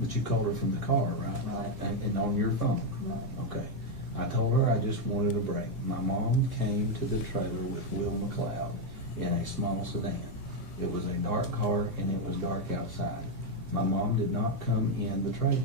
But you called her from the car, right? Right. And on your phone. But Okay. I told her I just wanted a break. My mom came to the trailer with Will McLeod in a small sedan. It was a dark car and it was dark outside. My mom did not come in the trailer.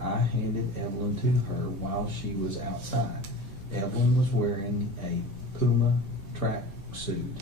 I handed Evelyn to her while she was outside. Evelyn was wearing a Puma track suit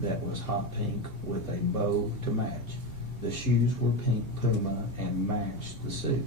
that was hot pink with a bow to match. The shoes were pink Puma and matched the suit.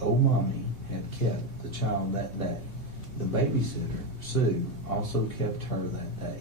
Old Mommy had kept the child that day. The babysitter, Sue, also kept her that day.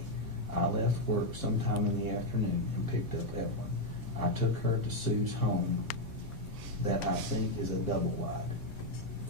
I left work sometime in the afternoon and picked up Evelyn. I took her to Sue's home that I think is a double wide,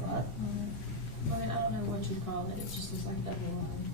right? I mean, I don't know what you call it, it's just looks like double line.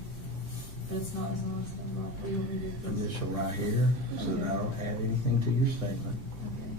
But it's not as long as double line. What do you want me to do? with this? Initial right here, so that I don't add anything to your statement. Okay.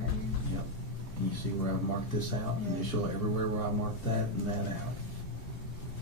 Right here. Yep. You see where I've marked this out? Yeah. Initial everywhere where I marked that and that out.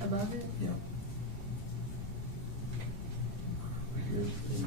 Above it? Yep. Here's the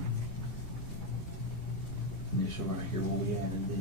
initial right here where we added this.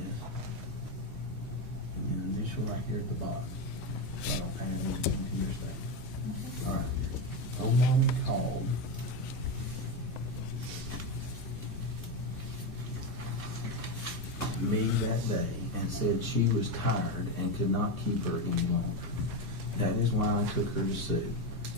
And then initial right here at the bottom. So I don't add anything to your statement. Okay. All right. Old Mommy called. me that day and said she was tired and could not keep her any longer. That is why I took her to Sue.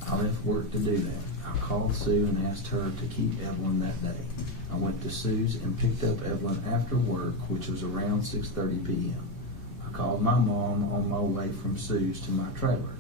I left work to do that. I called Sue and asked her to keep Evelyn that day. I went to Sue's and picked up Evelyn after work, which was around 6:30 p.m. I called my mom on my way from Sue's to my trailer.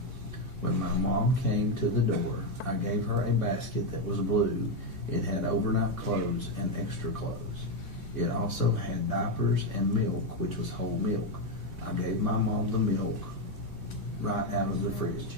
When my mom came to the door, I gave her a basket that was blue. It had overnight clothes and extra clothes. It also had diapers and milk, which was whole milk. I gave my mom the milk right out of the fridge.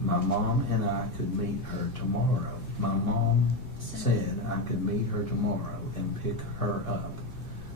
My mom and I could meet her tomorrow. My mom said I could meet her tomorrow and pick her up.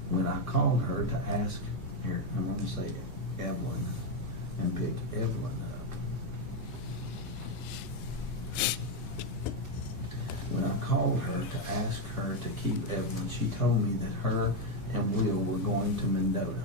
When I called her to ask, here, I'm going to say Evelyn, and pick Evelyn up. When I called her to ask her to keep Evelyn, she told me that her and Will were going to Mendota.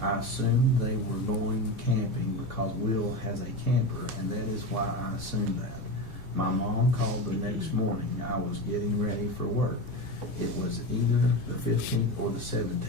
I assumed they were going camping because Will has a camper, and that is why I assumed that. My mom called the next morning. I was getting ready for work. It was either the 15th or the 17th.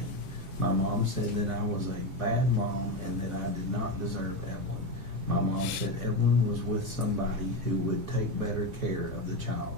My mom said that I was a bad mom and that I did not deserve Evelyn. My mom said Evelyn was with somebody who would take better care of the child.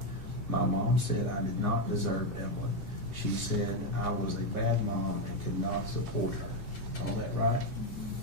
My mom said I did not deserve Evelyn. She said I was a bad mom and could not support her. All that right?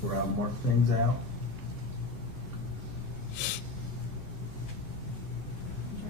Where I mark things out?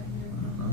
Uh-huh.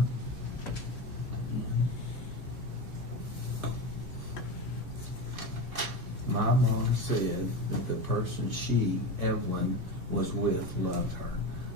My mom said that the person she, Evelyn, was with loved her.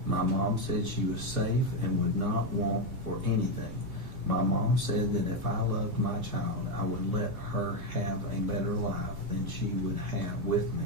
My mom said she was safe and would not want for anything. My mom said that if I loved my child, I would let her have a better life than she would have with me.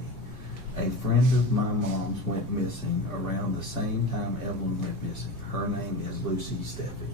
A friend of my mom's went missing around the same time Evelyn went missing. Her name is Lucy Steffi.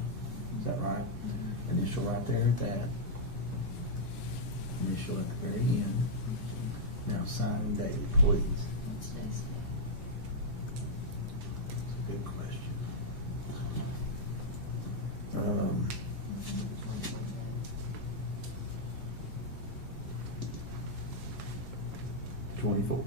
Is that right? Mm-hmm. Initial right there at that. Initial at the very end. Now sign and date, please. What's this? Good question. 24th.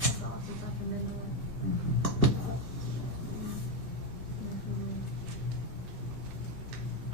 That's awesome. It's like a midnight. Mm-hmm.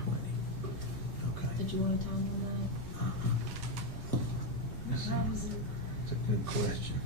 20. Okay. Did you want to tell me that? How was it? It's a good question.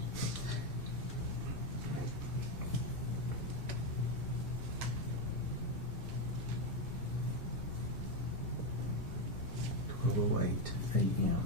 a.m.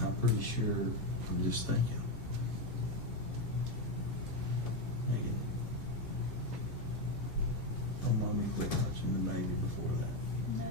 I'm pretty sure, I'm just thinking. Megan, don't mommy quit touching the baby before that. No.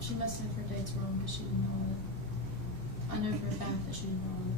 She must have her dates wrong because she didn't know it. I know for a fact that she didn't know it.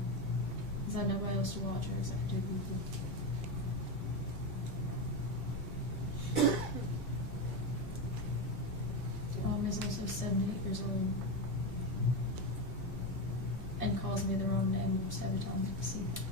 Because I had nobody else to watch her except for 2 people. Mom is also 78 years old. And calls me the wrong name almost every time I see her.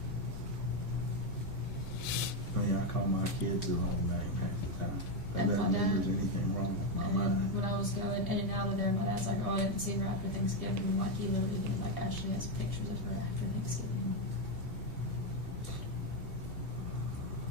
I mean, I call my kids the wrong name half the time. That That's my doesn't mean dad. there's anything wrong with my And mind. when I was going in and out of there, my dad's like, oh, I didn't see her after Thanksgiving. Like, he literally was like, Ashley has pictures of her after Thanksgiving.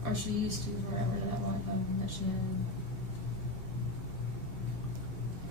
Or she used to forever, that one phone that she had.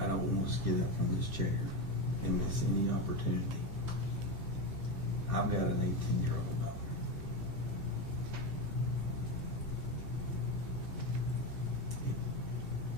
I don't want us to get up from this chair and miss any opportunity. I've got an 18-year-old daughter.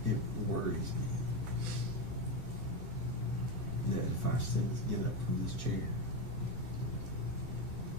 It worries me that if I said get up from this chair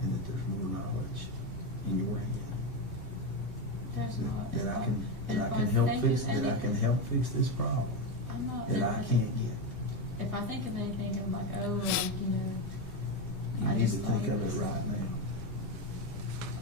and that there's more knowledge in your head There's not. that I can And that if I can I help think fix of that I any- can help fix this problem I'm not. that I can't get. If I think of anything, I'm like, oh, like, you know. You I need just to think thought of was- it right now.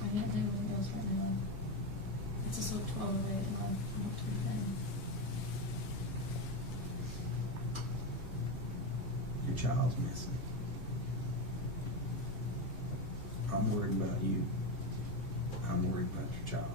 I can't think of anything else right now. It's just like 12:08 and I'm not too bad. child's missing. I'm worried about you. I'm worried about your child.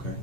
Okay?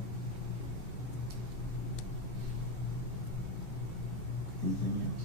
Anything else?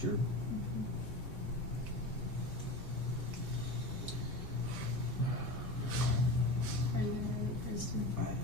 Sure. Are you gonna read it, Kristen? Fine.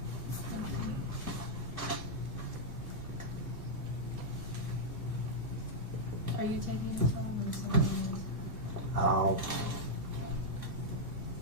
Are you taking it home or somebody else? I'll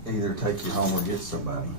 either take you home or get somebody.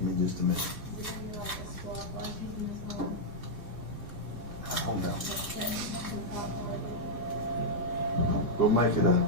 Give me just a minute. Is it gonna be like a squad, like taking this home? I don't know. Okay, some pop party. We'll make it a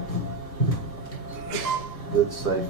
good, safe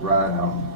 ride home.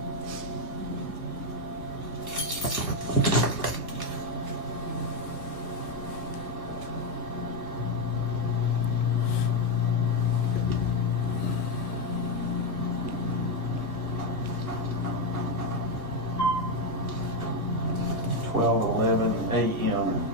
AM.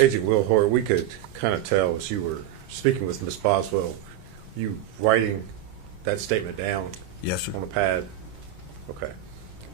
Agent Will Hoare, we could kind of tell as you were speaking with Ms. Boswell, you writing that statement down Yes, sir. on a pad? Okay.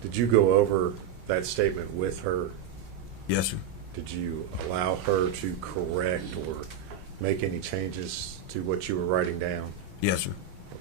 Did you go over that statement with her? Yes, sir. Did you allow her to correct or make any changes to what you were writing down? Yes, sir.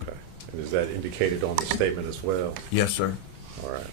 Okay. And is that indicated on the statement as well? Yes, sir. All right.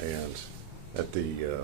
And at the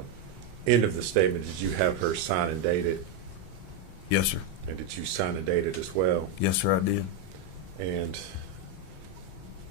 end of the statement, did you have her sign and date it? Yes, sir. And did you sign and date it as well? Yes, sir, I did. And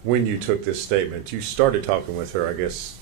when you took this statement, you started talking with her, I guess,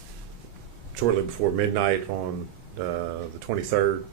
shortly before midnight on the 23rd.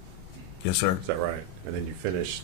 Yes, sir. Is that right? And then you finished,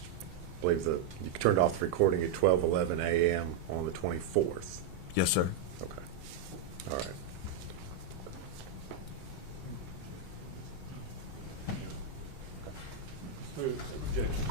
I believe you turned off the recording at 12:11 a.m. on the 24th. Yes, sir. Okay. All right. Objection.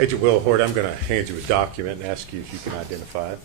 Agent Will Hoare, I'm going to hand you a document and ask you if you can identify it.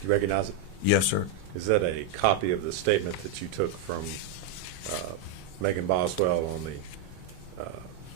Do you recognize it? Yes, sir. Is that a copy of the statement that you took from Megan Boswell on the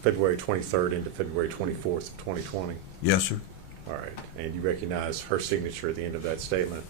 February 23rd into February 24th of 2020? Yes, sir. All right. And you recognize her signature at the end of that statement?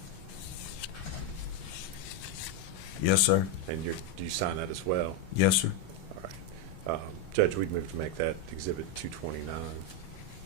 Yes, sir. And do you sign that as well? Yes, sir. All right. Judge, we'd move to make that Exhibit 229.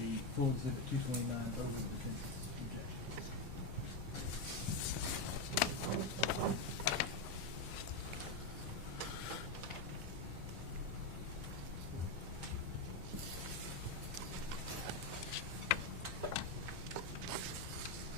The full exhibit 229 over the defense's objection.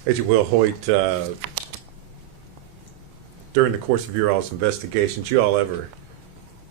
Agent Will Hoyt, during the course of your all's investigations, you all ever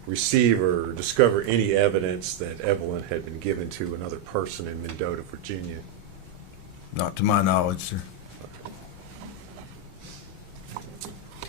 receive or discover any evidence that Evelyn had been given to another person in Mendota, Virginia? Not to my knowledge, sir.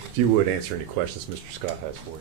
If you would answer any questions Mr. Scott has for you.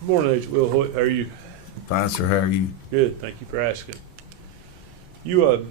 Good morning, Agent Will Hoyt. How are you? Fine, sir. How are you? Good. Thank you for asking. You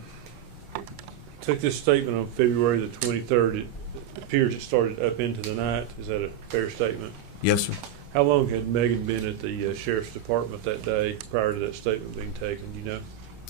took this statement on February the 23rd. It appears it started up into the night. Is that a fair statement? Yes, sir. How long had Megan been at the sheriff's department that day prior to that statement being taken? You know?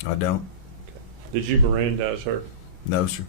I don't. Did you Mirandize her? No, sir.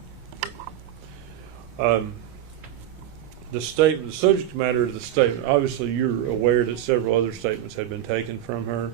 The statement, the subject matter of the statement, obviously you're aware that several other statements had been taken from her.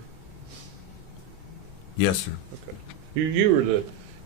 Yes, sir. Okay. You're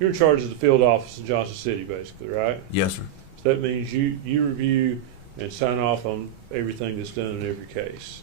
in charge of the field office in Johnson City, basically, right? Yes, sir. So that means you review and sign off on everything that's done in every case.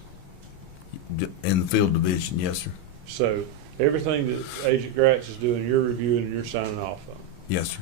In the field division, yes, sir. So everything that Agent Gratz is doing, you're reviewing and you're signing off on. Yes, sir.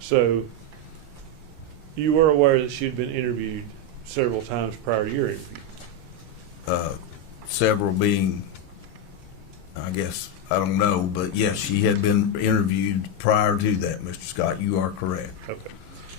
So you were aware that she had been interviewed several times prior to your interview. Several being, I guess, I don't know, but yes, she had been interviewed prior to that, Mr. Scott. You are correct. Okay.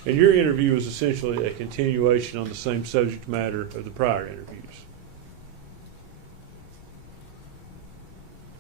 And your interview was essentially a continuation on the same subject matter of the prior interviews.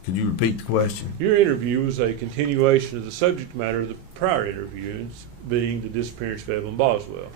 Could you repeat the question? Your interview was a continuation of the subject matter of the prior interviews, being the disappearance of Evelyn Boswell.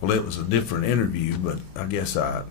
Well, it was a different interview, but I guess I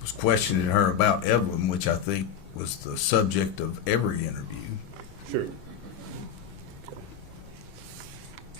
was questioning her about Evelyn, which I think was the subject of every interview. Sure.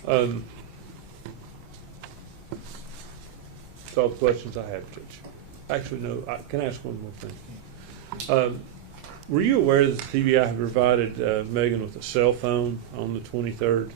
That's all the questions I have, Judge. Actually, no, I can ask one more thing. Were you aware that the TBI had provided Megan with a cell phone on the 23rd?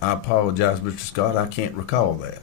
I apologize, Mr. Scott. I can't recall that.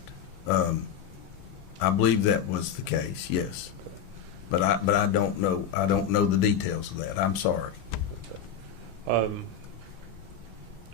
I believe that was the case, yes. But I don't know. I don't know the details of that. I'm sorry.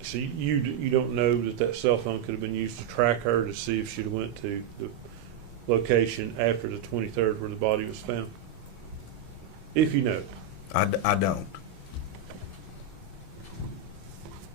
So you don't know that cell phone could have been used to track her to see if she'd went to the location after the 23rd where the body was found? If you know. I don't.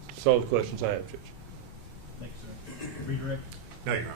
That's all the questions I have, Judge. Thank you, sir. Redirect, No, Your Honor.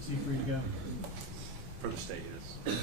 is he free to go? For the state is.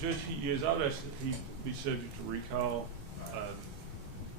Judge, he is. I would ask that he be subject to recall,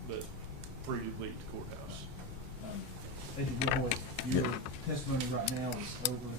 but free to leave the courthouse. Agent Wood, your testimony right now is over.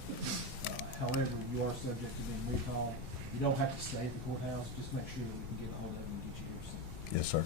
However, you are subject to being recalled. You don't have to stay at the courthouse. Just make sure that we can get a hold of him and get you here soon. Yes, sir.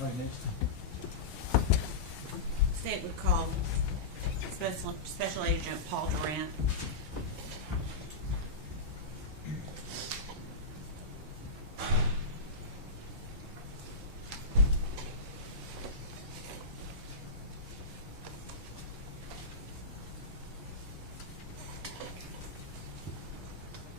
Right, next. State would call Special Agent Paul Durant.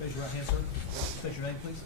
Raise your right hand, sir. State your name, please.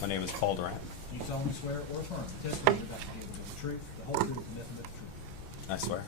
My name is Paul Durant. Do you solemnly swear or affirm the testimony you're about to give is the truth, the whole truth, and nothing but the truth? I swear.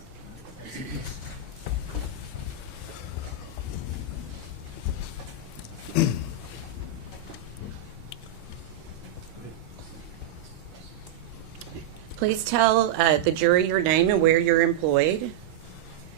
Please tell the jury your name and where you're employed.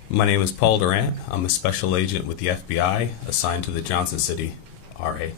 My name is Paul Durant. I'm a special agent with the FBI assigned to the Johnson City RA.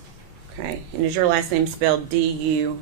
Okay. And is your last name spelled D-U-R-A-N-T?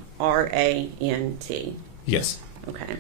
Yes. Okay.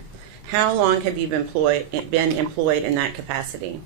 How long have you been employed in that capacity?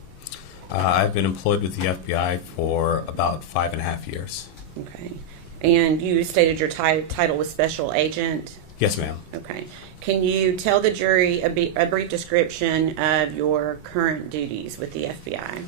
I've been employed with the FBI for about 5.5 years. Okay. And you stated your title was special agent? Yes, ma'am. Okay. Can you tell the jury a brief description of your current duties with the FBI?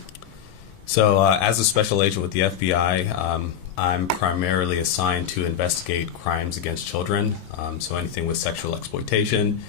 So, as a special agent with the FBI, I'm primarily assigned to investigate crimes against children. So anything with sexual exploitation,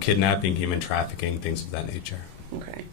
kidnapping, human trafficking, things of that nature. Okay.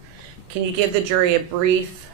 Can you give the jury a brief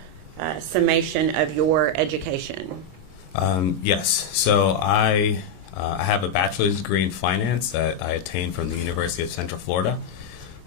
summation of your education? Yes. So I have a bachelor's degree in finance that I attained from the University of Central Florida.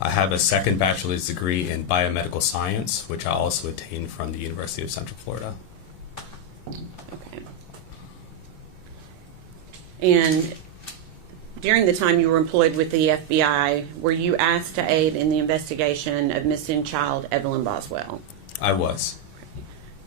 I have a second bachelor's degree in biomedical science, which I also attained from the University of Central Florida. Okay. And during the time you were employed with the FBI, were you asked to aid in the investigation of missing child Evelyn Boswell? I was.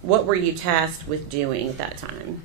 What were you tasked with doing at that time?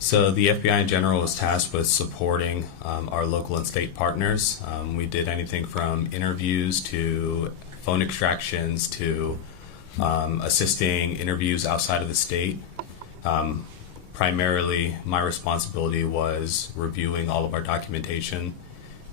So the FBI in general was tasked with supporting our local and state partners. We did anything from interviews to phone extractions to assisting interviews outside of the state. Primarily, my responsibility was reviewing all of our documentation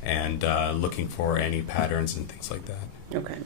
and looking for any patterns and things like that. Okay.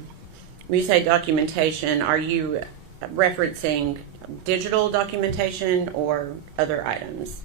When you say documentation, are you referencing digital documentation or other items?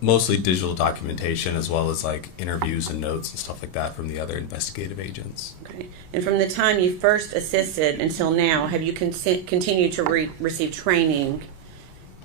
Mostly digital documentation, as well as like interviews and notes and stuff like that from the other investigative agents. Okay. And from the time you first assisted until now, have you continued to receive training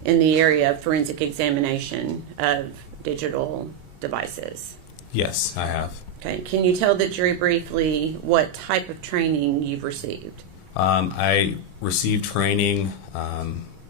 in the area of forensic examination of digital devices? Yes, I have. Okay. Can you tell the jury briefly what type of training you've received? I received training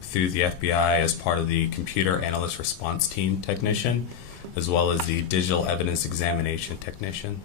through the FBI as part of the Computer Analyst Response Team technician, as well as the Digital Evidence Examination technician.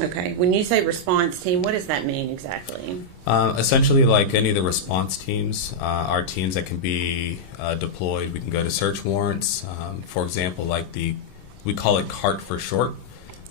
Okay. When you say response team, what does that mean exactly? Essentially, like any of the response teams, are teams that can be deployed. We can go to search warrants. For example, like we call it CART for short.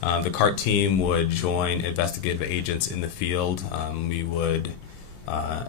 The CART team would join investigative agents in the field. We would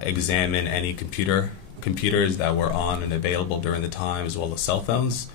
examine any computers that were on and available during the time, as well as cell phones,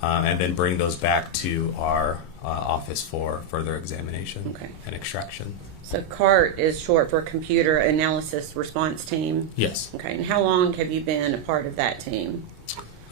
and then bring those back to our office for further examination and extraction. So CART is short for Computer Analysis Response Team? Yes. Okay. And how long have you been a part of that team?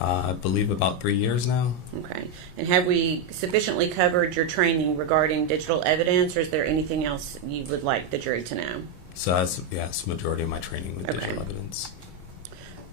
I believe about 3 years now. Okay. And have we sufficiently covered your training regarding digital evidence, or is there anything else you would like the jury to know? So that's the majority of my training with digital evidence.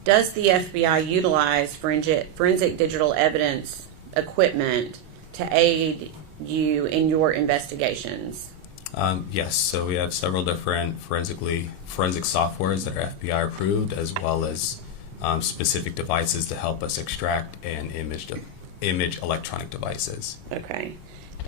Does the FBI utilize forensic digital evidence equipment to aid you in your investigations? Yes, so we have several different forensic softwares that are FBI approved, as well as specific devices to help us extract and image electronic devices. Okay.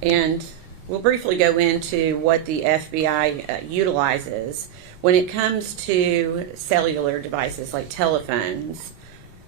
And we'll briefly go into what the FBI utilizes. When it comes to cellular devices like telephones,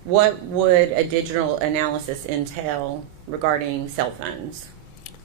what would a digital analysis entail regarding cell phones?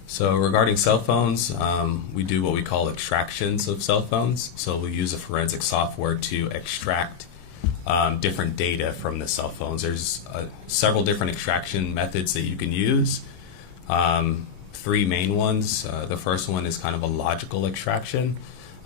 So regarding cell phones, we do what we call extractions of cell phones. So we use a forensic software to extract different data from the cell phones. There's several different extraction methods that you can use. 3 main ones. The first one is kind of a logical extraction.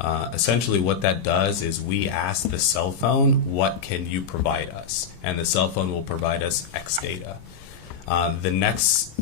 Essentially what that does is we ask the cell phone, what can you provide us? And the cell phone will provide us X data. The next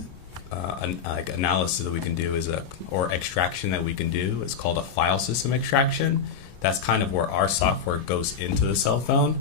analysis that we can do or extraction that we can do is called a file system extraction. That's kind of where our software goes into the cell phone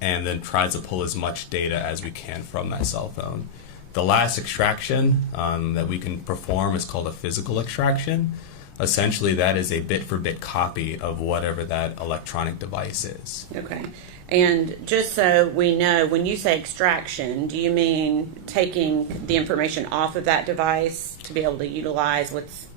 and then tries to pull as much data as we can from that cell phone. The last extraction that we can perform is called a physical extraction. Essentially, that is a bit-for-bit copy of whatever that electronic device is. Okay. And just so we know, when you say extraction, do you mean taking the information off of that device to be able to utilize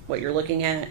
what you're looking at?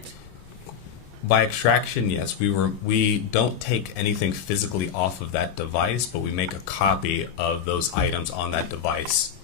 By extraction, yes. We don't take anything physically off of that device, but we make a copy of those items on that device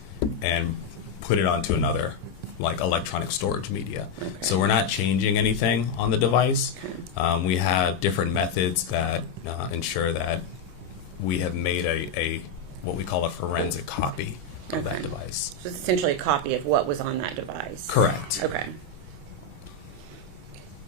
and put it onto another like electronic storage media. Okay. So we're not changing anything on the device. Okay. We have different methods that ensure that we have made a what we call a forensic copy of that Okay. device. So it's essentially a copy of what was on that device. Correct. Okay.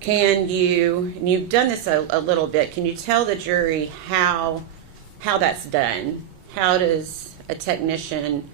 Can you, and you've done this a little bit, can you tell the jury how that's done? How does a technician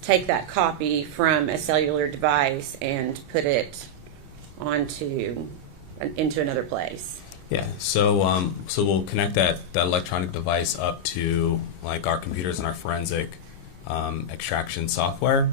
take that copy from a cellular device and put it into another place? Yeah. So we'll connect that electronic device up to like our computers and our forensic extraction software.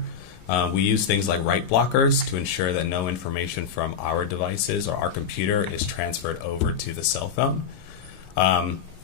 We use things like write blockers to ensure that no information from our devices or our computer is transferred over to the cell phone.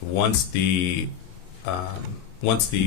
Once the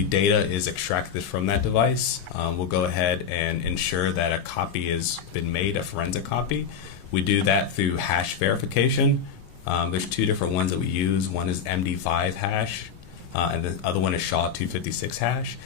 data is extracted from that device, we'll go ahead and ensure that a copy has been made, a forensic copy. We do that through hash verification. There's two different ones that we use. One is MD5 hash, and the other one is SHA-256 hash.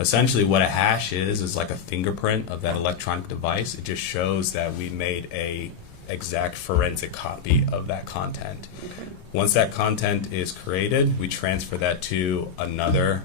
Essentially what a hash is like a fingerprint of that electronic device. It just shows that we made a exact forensic copy of that content. Okay. Once that content is created, we transfer that to another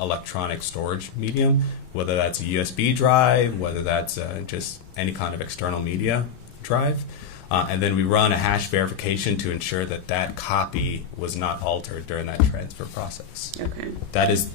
electronic storage medium, whether that's a USB drive, whether that's just any kind of external media drive. And then we run a hash verification to ensure that that copy was not altered during that transfer process. Okay. That is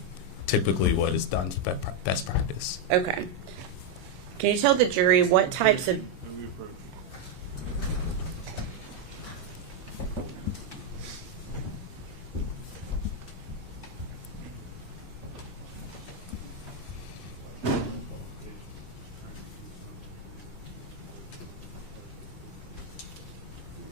typically what is done best practice. Okay. Can you tell the jury what types of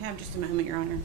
have just a moment, Your Honor.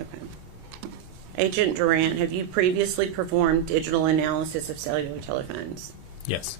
Okay. Agent Durant, have you previously performed digital analysis of cellular telephones? Yes.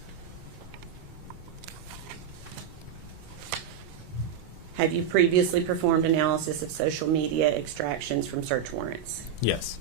Have you previously performed analysis of social media extractions from search warrants? Yes.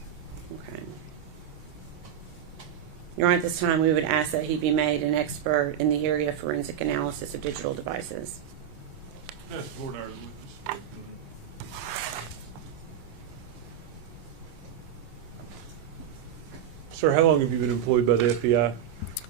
Okay. Your Honor, at this time, we would ask that he be made an expert in the area of forensic analysis of digital devices. That's the board order witness. Sir, how long have you been employed by the FBI?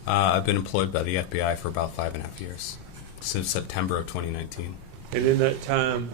I've been employed by the FBI for about 5.5 years, since September of 2019. And in that time,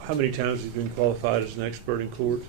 how many times have you been qualified as an expert in court?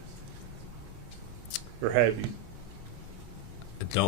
Or have you?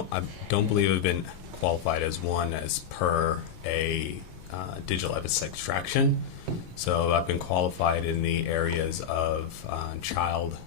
I don't believe I've been qualified as one as per a digital evidence extraction. So I've been qualified in the areas of child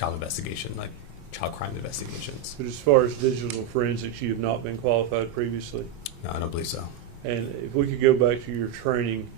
investigation, like child crime investigations. But as far as digital forensics, you have not been qualified previously? No, I don't believe so. And if we could go back to your training,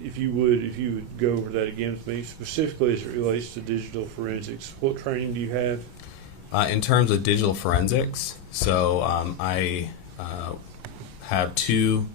if you would go over that again with me, specifically as it relates to digital forensics, what training do you have? In terms of digital forensics, so I have two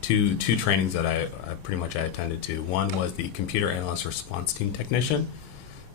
trainings that I pretty much attended to. One was the computer analyst response team technician.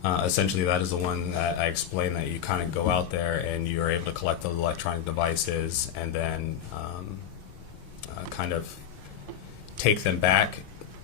Essentially, that is the one that I explained that you kind of go out there and you're able to collect those electronic devices and then kind of take them back,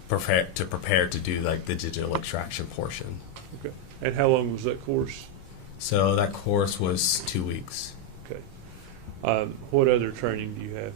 prepare to do like the digital extraction portion. Okay. And how long was that course? So that course was 2 weeks. Okay. What other training do you have?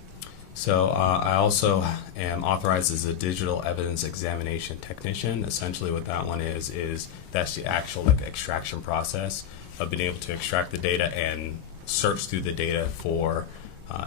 So I also am authorized as a digital evidence examination technician. Essentially what that one is that's the actual like extraction process of being able to extract the data and search through the data for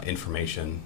information,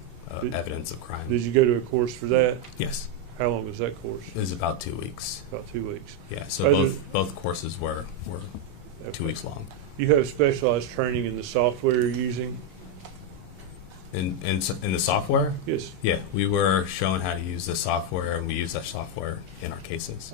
evidence of crime. Did you go to a course for that? Yes. How long was that course? It was about 2 weeks. About 2 weeks. Yeah, so both courses were Okay. 2 weeks long. You have specialized training in the software you're using? In the software? Yes. Yeah, we were shown how to use the software, and we use that software in our cases.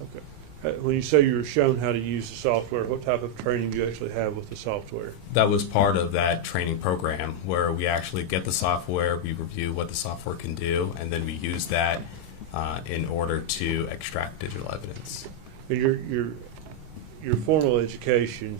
Okay. When you say you were shown how to use the software, what type of training do you actually have with the software? That was part of that training program where we actually get the software, we review what the software can do, and then we use that in order to extract digital evidence. And your formal education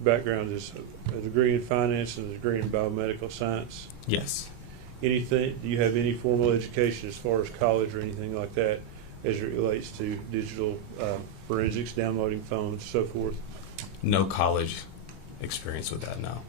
background is a degree in finance and a degree in biomedical science? Yes. Do you have any formal education as far as college or anything like that as it relates to digital forensics, downloading phones, so forth? No college experience with that, no.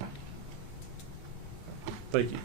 Okay. Thank you.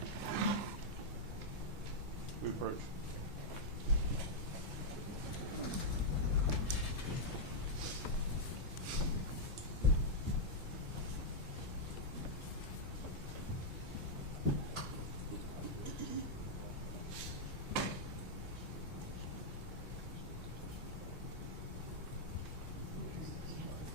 We approach.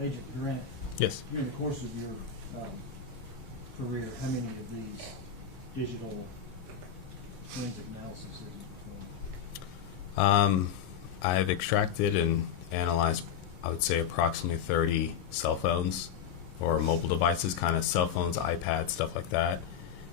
Agent Grant, Yes. during the course of your career, how many of these digital forensic analysis have you performed? I've extracted and analyzed, I would say, approximately 30 cell phones or mobile devices, kind of cell phones, iPads, stuff like that.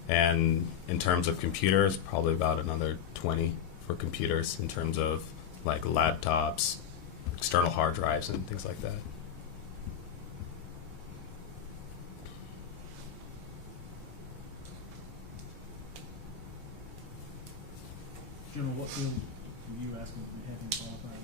And in terms of computers, probably about another 20 for computers in terms of like laptops, external hard drives, and things like that. General, what field were you asking to have him qualified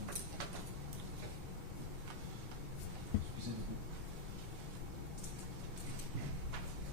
in? Specifically?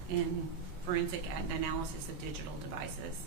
In forensic analysis of digital devices.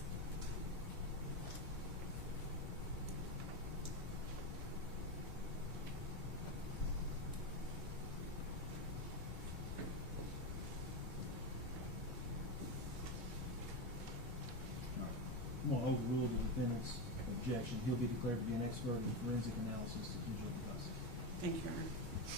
I'm gonna overrule the defendant's objection. He'll be declared to be an expert in forensic analysis of digital devices, Thank you, Your Honor.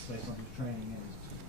based on his training and his experience.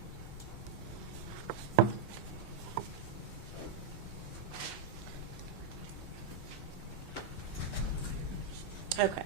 Okay.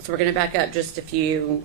So we're going to back up just a few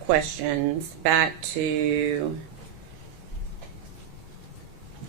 questions back to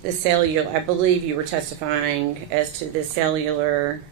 the cellular. I believe you were testifying as to the cellular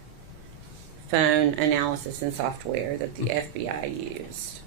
phone analysis and software that the FBI used.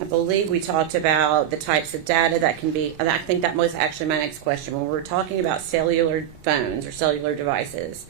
I believe we talked about the types of data that can be, and I think that was actually my next question. When we're talking about cellular phones or cellular devices,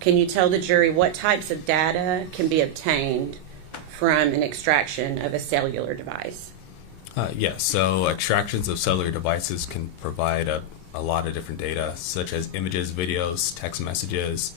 can you tell the jury what types of data can be obtained from an extraction of a cellular device? Yes, so extractions of cellular devices can provide a lot of different data, such as images, videos, text messages.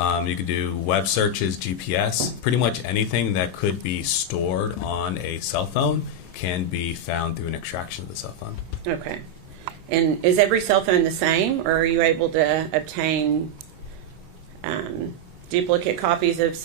You could do web searches, GPS. Pretty much anything that could be stored on a cell phone can be found through an extraction of the cell phone. Okay. And is every cell phone the same, or are you able to obtain duplicate copies of,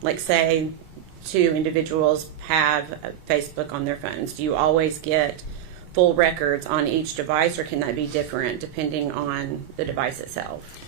like, say, two individuals have Facebook on their phones? Do you always get full records on each device, or can that be different depending on the device itself?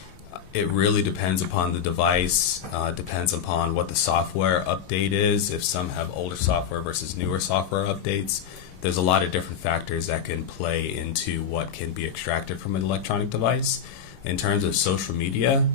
It really depends upon the device, depends upon what the software update is, if some have older software versus newer software updates. There's a lot of different factors that can play into what can be extracted from an electronic device. In terms of social media,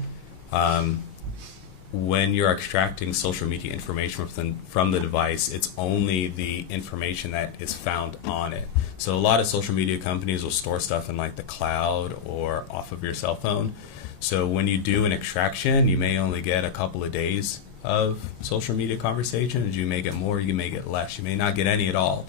when you're extracting social media information from the device, it's only the information that is found on it. So a lot of social media companies will store stuff in like the cloud or off of your cell phone. So when you do an extraction, you may only get a couple of days of social media conversations. You may get more, you may get less. You may not get any at all.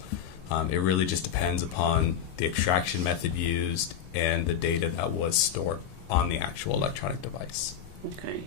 It really just depends upon the extraction method used and the data that was stored on the actual electronic device. Okay.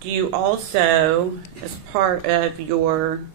Do you also, as part of your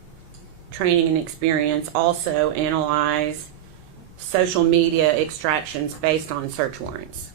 training and experience, also analyze social media extractions based on search warrants?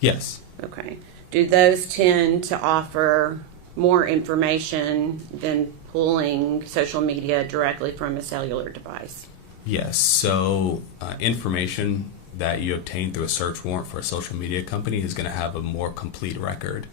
Yes. Okay. Do those tend to offer more information than pulling social media directly from a cellular device? Yes. So information that you obtain through a search warrant for a social media company is going to have a more complete record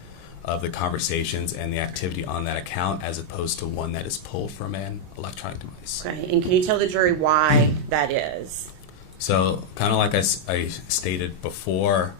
of the conversations and the activity on that account, as opposed to one that is pulled from an electronic device. Okay. And can you tell the jury why that is? So kind of like I stated before,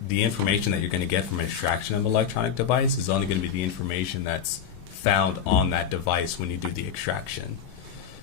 the information that you're going to get from an extraction of an electronic device is only going to be the information that's found on that device when you do the extraction.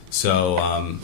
So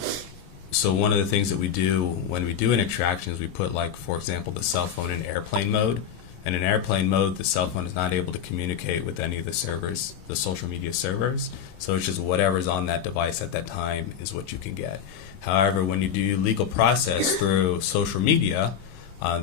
so one of the things that we do when we do an extraction is we put, like, for example, the cell phone in airplane mode. And in airplane mode, the cell phone is not able to communicate with any of the servers, the social media servers. So it's just whatever's on that device at that time is what you can get. However, when you do legal process through social media,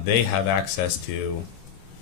they have access to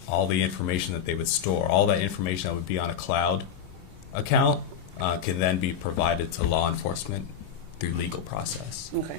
all the information that they would store. All that information that would be on a cloud account can then be provided to law enforcement through legal process. Okay.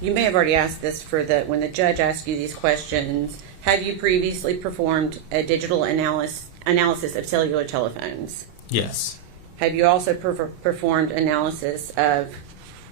You may have already asked this when the judge asked you these questions. Have you previously performed a digital analysis of cellular telephones? Yes. Have you also performed analysis of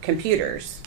computers?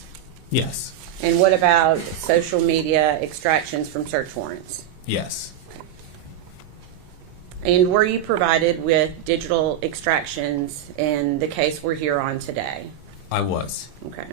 Yes. And what about social media extractions from search warrants? Yes. And were you provided with digital extractions in the case we're here on today? I was. Okay.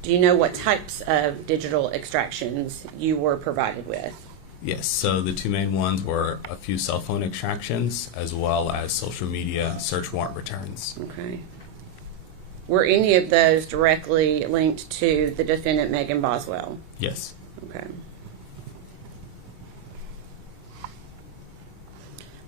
Do you know what types of digital extractions you were provided with? Yes, so the two main ones were a few cell phone extractions as well as social media search warrant returns. Okay. Were any of those directly linked to the defendant, Megan Boswell? Yes. Okay.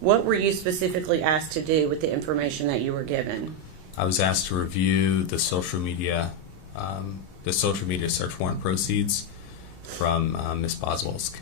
What were you specifically asked to do with the information that you were given? I was asked to review the social media the social media search warrant proceeds from Ms. Boswell's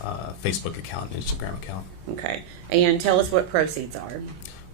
Facebook account and Instagram account. Okay. And tell us what proceeds are.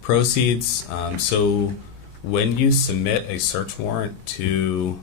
Proceeds, so when you submit a search warrant to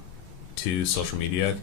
social media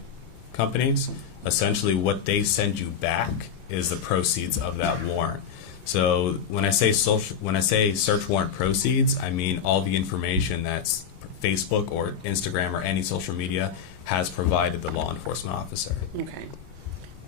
companies, essentially what they send you back is the proceeds of that warrant. So when I say search warrant proceeds, I mean all the information that's Facebook or Instagram or any social media has provided the law enforcement officer. Okay.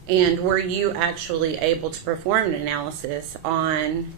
And were you actually able to perform an analysis on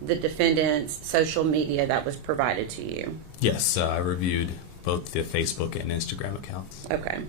the defendant's social media that was provided to you? Yes, I reviewed both the Facebook and Instagram accounts. Okay.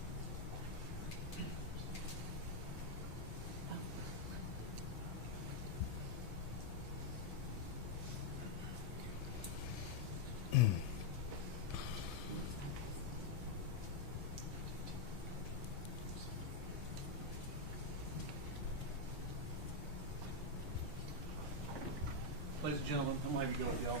Ladies and gentlemen, I'm ready to go, y'all.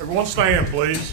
Everyone stand, please.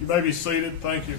You may be seated. Thank you.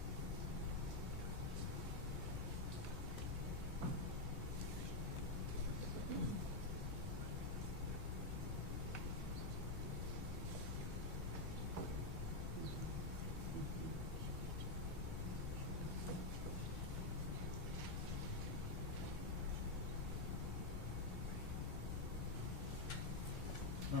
All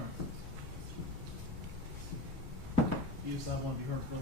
right. Yes, I want to be heard from.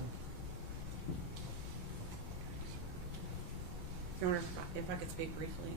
Your Honor, if I could speak briefly.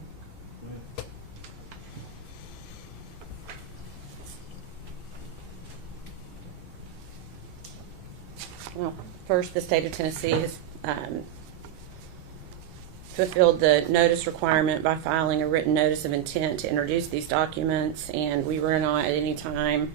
Well, first, the state of Tennessee has fulfilled the notice requirement by filing a written notice of intent to introduce these documents, and we were not at any time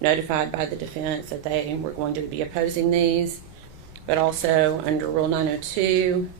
notified by the defense that they were going to be opposing these. But also under Rule 902,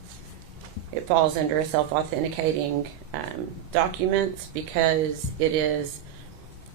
it falls under a self-authenticating documents because it is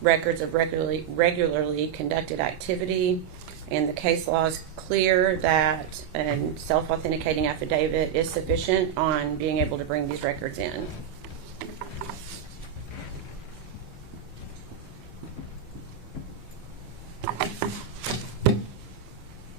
records of regularly conducted activity, and the case law is clear that a self-authenticating affidavit is sufficient on being able to bring these records in.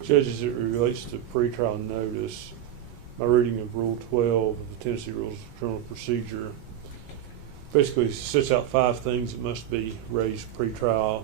Judge, as it relates to pretrial notice, my reading of Rule 12 of the Tennessee Rules of Criminal Procedure basically sets out 5 things that must be raised pretrial: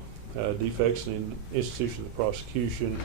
defects in the institution of the prosecution,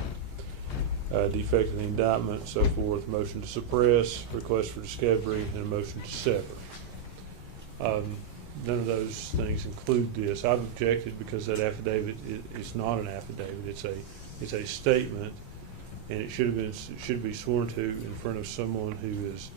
defect in the indictment, so forth, motion to suppress, request for discovery, and a motion to sever. None of those things include this. I've objected because that affidavit is not an affidavit; it's a statement, and it should be sworn to in front of someone who is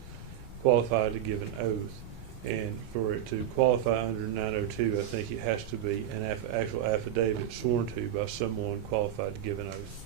qualified to give an oath. And for it to qualify under 902, I think it has to be an actual affidavit sworn to by someone qualified to give an oath.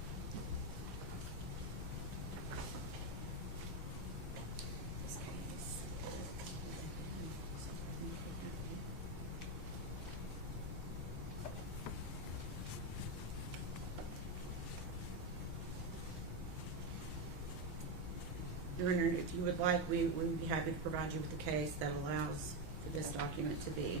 Your Honor, if you would like, we would be happy to provide you with a case that allows for this document to be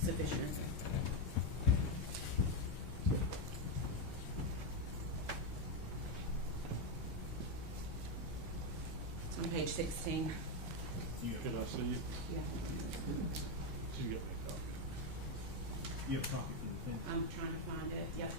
sufficient. It's on page 16. Could I see it? Yeah. So you got my copy. You have a copy for the defense? I'm trying to find it. Yep.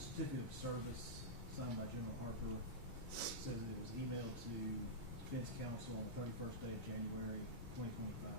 certificate of service signed by General Harper says it was emailed to Defense Counsel on the 31st day of January 2025.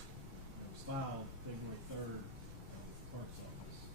It was filed February 3rd at the clerk's office.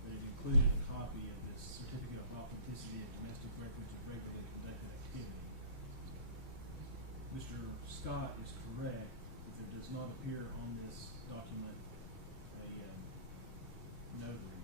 But it included a copy of this certificate of authenticity of domestic records of regularly conducted activity. Mr. Scott is correct that there does not appear on this document a notary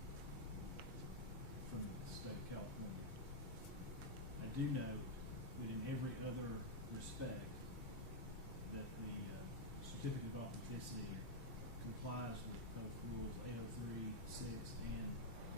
from the state of California. I do note that in every other respect that the certificate of authenticity complies with both rules 803, 6, and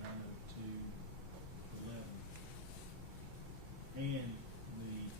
902, 11. And the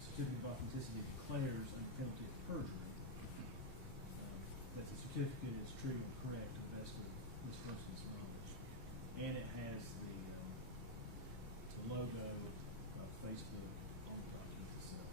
certificate of authenticity declares under penalty of perjury that the certificate is true and correct to the best of this person's knowledge. And it has the logo of Facebook on the document itself.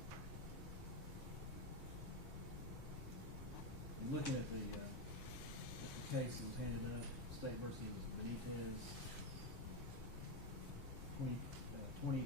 And looking at the case that was handed up, State versus Benitez, 2022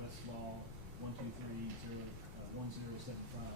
Westlaw 123-1075.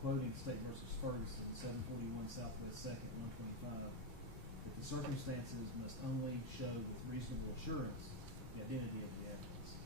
Quoting State versus Ferguson, 741 Southwest 2nd, 125, that the circumstances must only show with reasonable assurance the identity of the evidence.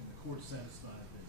And the court satisfied that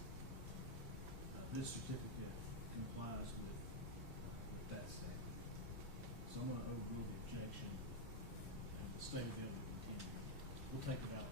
this certificate complies with that standard. So I'm going to overrule the objection, and the state will be able to continue. We'll take about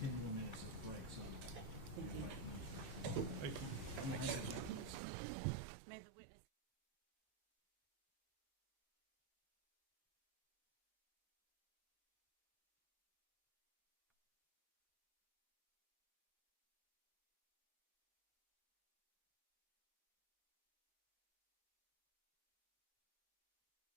10 more minutes of break, so. Thank you.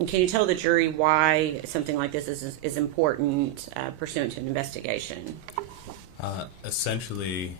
And can you tell the jury why something like this is important pursuant to an investigation? Essentially,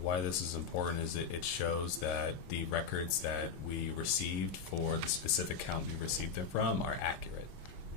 why this is important is it shows that the records that we received for the specific count we received them from are accurate.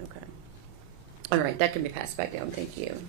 Okay. All right, that can be passed back down. Thank you.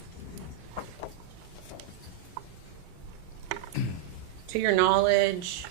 To your knowledge,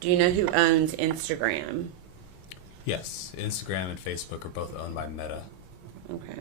do you know who owns Instagram? Yes, Instagram and Facebook are both owned by Meta. Okay.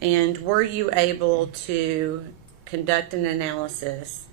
And were you able to conduct an analysis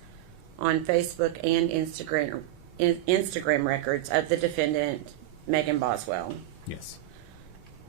on Facebook and Instagram records of the defendant, Megan Boswell? Yes.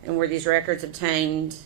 And were these records obtained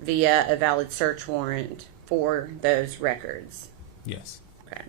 via a valid search warrant for those records? Yes. Okay.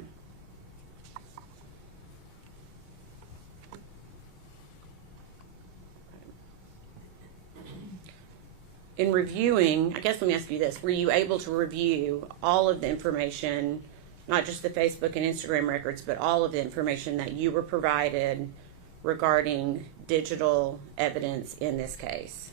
In reviewing, I guess let me ask you this, were you able to review all of the information, not just the Facebook and Instagram records, but all of the information that you were provided regarding digital evidence in this case?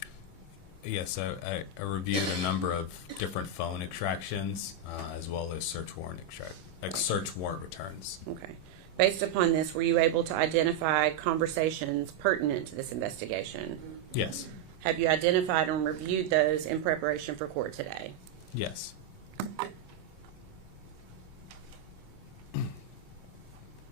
Yes, I reviewed a number of different phone extractions as well as search warrant returns. Okay. Based upon this, were you able to identify conversations pertinent to this investigation? Yes. Have you identified and reviewed those in preparation for court today? Yes.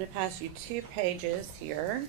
I'm going to pass you 2 pages here.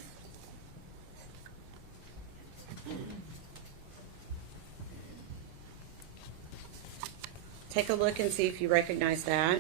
Take a look and see if you recognize that.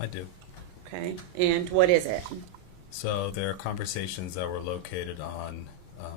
I do. Okay. And what is it? So there are conversations that were located on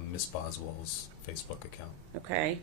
Miss Boswell's Facebook account. Okay.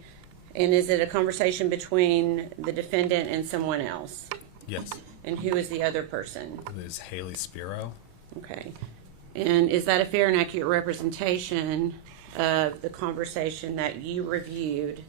And is it a conversation between the defendant and someone else? Yes. And who is the other person? It is Haley Spiro. Okay. And is that a fair and accurate representation of the conversation that you reviewed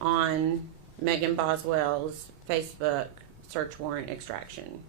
on Megan Boswell's Facebook search warrant extraction?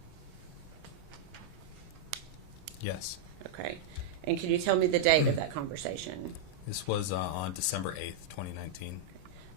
Yes. Okay. And can you tell me the date of that conversation? This was on December 8th, 2019.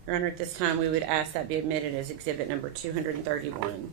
Your Honor, at this time, we would ask that be admitted as exhibit number 231.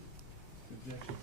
Objection.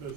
Yes.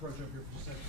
Approach up here for a second.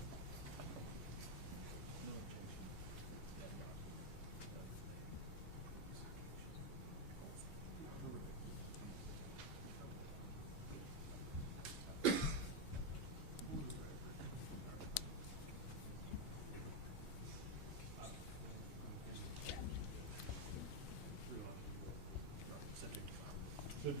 signature.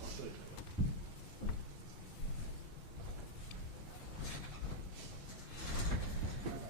I'll say that.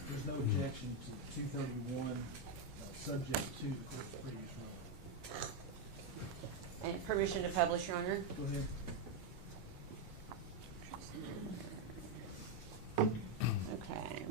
There's no objection to 231, subject to the court's previous ruling. And permission to publish, Your Honor? Go ahead. Okay.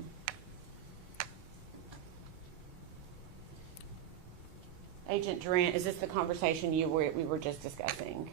Agent Durant, is this the conversation we were just discussing?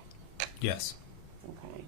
Yes. Okay.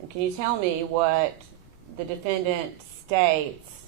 And can you tell me what the defendant states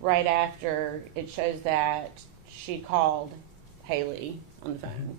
right after it shows that she called Haley on the phone?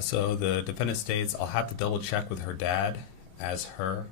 So the defendant states, I'll have to double check with her dad as her,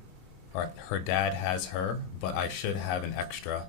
or her dad has her, but I should have an extra.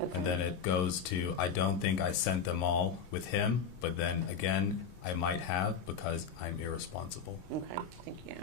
Okay. And then it goes to, I don't think I sent them all with him, but then again, I might have because I'm irresponsible. Okay, thank you.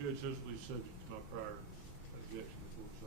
Judge, this will be subject to my prior objection before so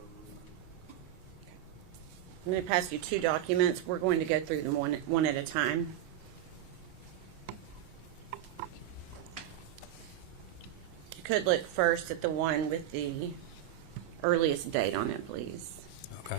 I'm going to pass you two documents. We're going to go through them one at a time. You could look first at the one with the earliest date on it, please. Okay.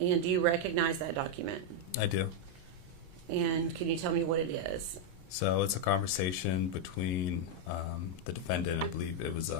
And do you recognize that document? I do. And can you tell me what it is? So it's a conversation between the defendant, I believe it was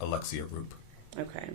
Alexia Roop. Okay.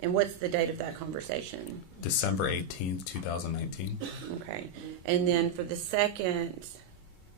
And what's the date of that conversation? December 18th, 2019. Okay. And then for the second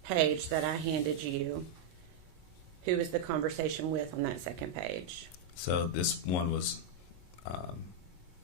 page that I handed you, who was the conversation with on that second page? So this one was,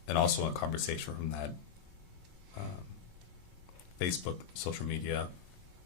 and also a conversation from that Facebook social media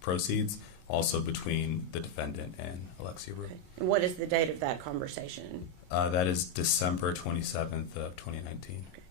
proceeds, also between the defendant and Alexia Roop. Okay. And what is the date of that conversation? That is December 27th of 2019. Okay.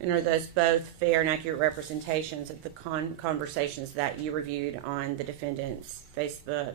And are those both fair and accurate representations of the conversations that you reviewed on the defendant's Facebook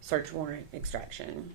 search warrant extraction?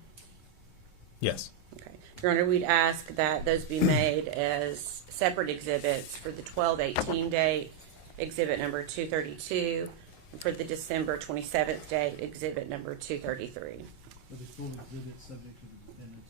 Yes. Okay. Your Honor, we'd ask that those be made as separate exhibits for the 12/18 date, exhibit number 232, and for the December 27th date, exhibit number 233. For the full exhibit, subject to the defendant's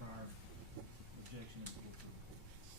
prior objection and full approval.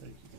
Thank you.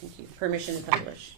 Thank you. Permission to publish.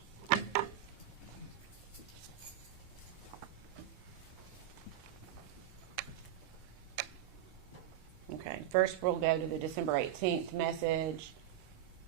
Okay, first we'll go to the December 18th message.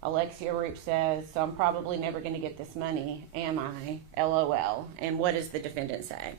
Alexia Roop says, so I'm probably never going to get this money, am I? LOL. And what does the defendant say?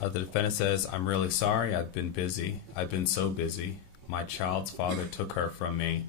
The defendant says, I'm really sorry. I've been busy. I've been so busy. My child's father took her from me,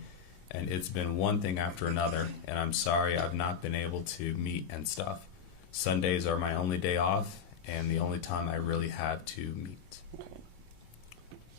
and it's been one thing after another, and I'm sorry I've not been able to meet and stuff. Sundays are my only day off, and the only time I really have to meet. Okay.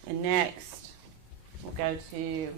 And next, we'll go to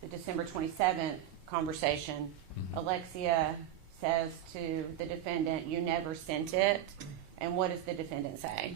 the December 27th conversation. Mm-hmm. Alexia says to the defendant, you never sent it. And what does the defendant say?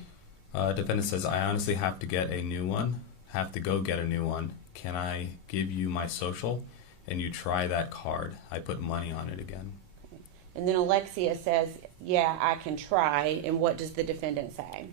Defendant says, I honestly have to get a new one. Have to go get a new one. Can I give you my social? And you try that card. I put money on it again. And then Alexia says, yeah, I can try. And what does the defendant say?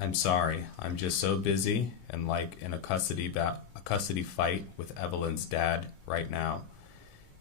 I'm sorry. I'm just so busy and like in a custody fight with Evelyn's dad right now.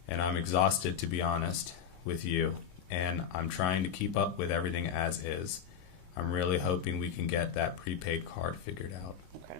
And I'm exhausted, to be honest with you. And I'm trying to keep up with everything as is. I'm really hoping we can get that prepaid card figured out. Okay.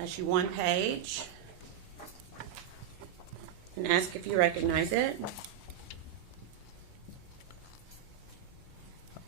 Pass you one page and ask if you recognize it.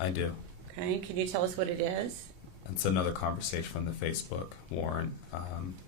I do. Okay, can you tell us what it is? It's another conversation from the Facebook warrant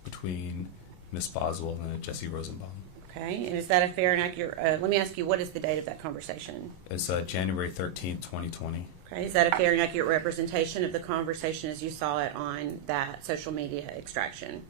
between Miss Boswell and Jesse Rosenbaum. Okay, and is that a fair and accurate? Let me ask you, what is the date of that conversation? It's January 13th, 2020. Okay, is that a fair and accurate representation of the conversation as you saw it on that social media extraction?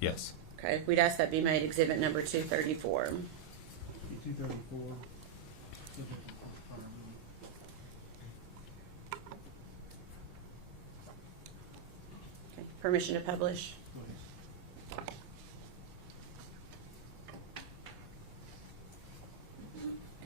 Yes. Okay, we'd ask that be made exhibit number 234. 234. Okay, permission to publish.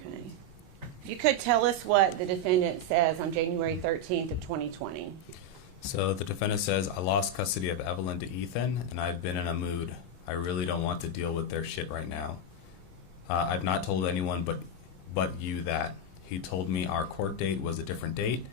Okay. If you could tell us what the defendant says on January 13th of 2020. So the defendant says, I lost custody of Evelyn to Ethan, and I've been in a mood. I really don't want to deal with their shit right now. I've not told anyone but you that. He told me our court date was a different date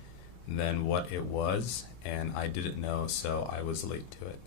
than what it was, and I didn't know, so I was late to it.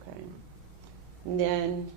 Okay. And then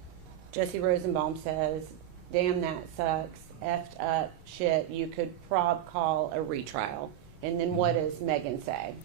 Jesse Rosenbaum says, damn, that sucks. Effed up shit. You could call a retrial. And then what does Megan say?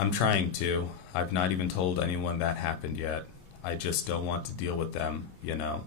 I'm trying to. I've not even told anyone that happened yet. I just don't want to deal with them, you know.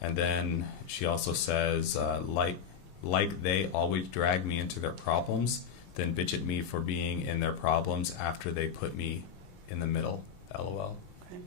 And then she also says, like they always drag me into their problems, then bitch at me for being in their problems after they put me in the middle. LOL. Okay.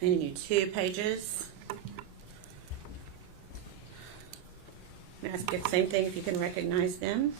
Handing you 2 pages. And ask the same thing if you can recognize them.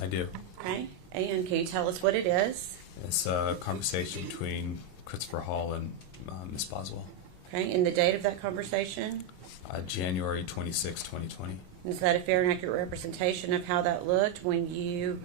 I do. Okay. And can you tell us what it is? It's a conversation between Christopher Hall and Miss Boswell. Okay. And the date of that conversation? January 26, 2020. Is that a fair and accurate representation of how that looked when you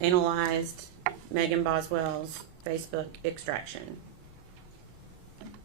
analyzed Megan Boswell's Facebook extraction?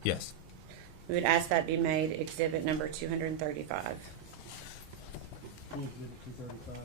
Yes. We would ask that be made exhibit number 235. Exhibit 235.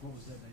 What was that date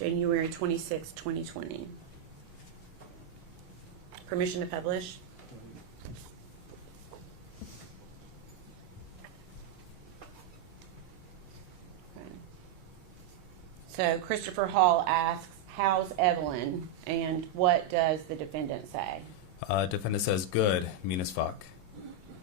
again? January 26, 2020. Permission to publish? So Christopher Hall asks, how's Evelyn? And what does the defendant say? Defendant says, good, mean as fuck.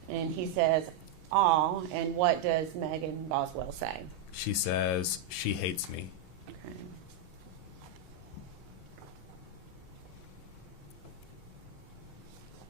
And he says, aw. And what does Megan Boswell say? She says, she hates me. Okay.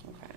Okay.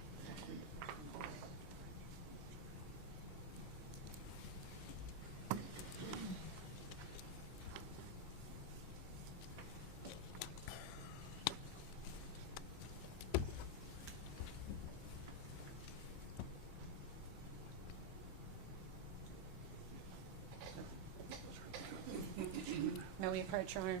May we approach your arm?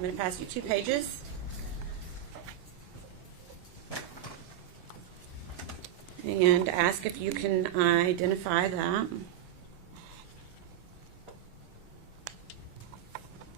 I'm going to pass you 2 pages. And ask if you can identify that.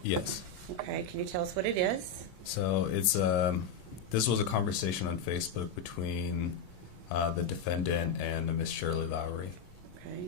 Yes. Okay, can you tell us what it is? So it's this was a conversation on Facebook between the defendant and Miss Shirley Lowry. Okay.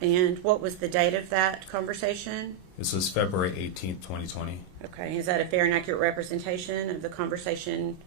And what was the date of that conversation? This was February 18th, 2020. Okay, is that a fair and accurate representation of the conversation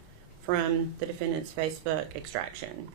from the defendant's Facebook extraction?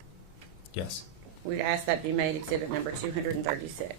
Yes. We'd ask that be made exhibit number 236.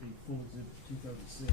The full exhibit 236.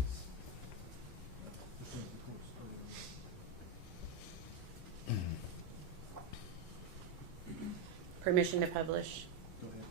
Permission to publish. Go ahead.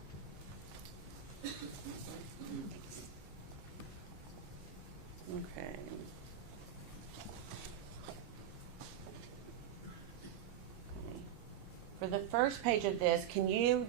Okay. For the first page of this, I'm trying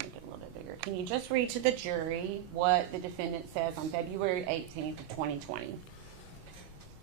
to get a little bit bigger. Can you just read to the jury what the defendant says on February 18th of 2020?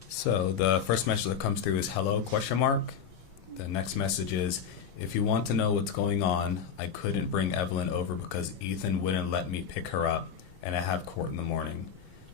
So the first message that comes through is hello ? The next message is, if you want to know what's going on, I couldn't bring Evelyn over because Ethan wouldn't let me pick her up, and I have court in the morning.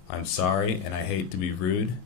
I'm sorry, and I hate to be rude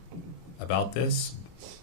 about this,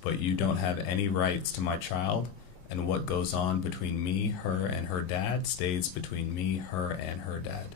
but you don't have any rights to my child, and what goes on between me, her, and her dad stays between me, her, and her dad.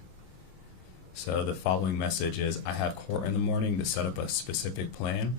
So the following message is, I have court in the morning to set up a specific plan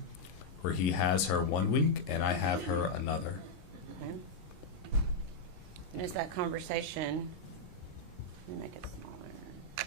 where he has her 1 week and I have her another. Okay. And is that conversation, let me make it smaller.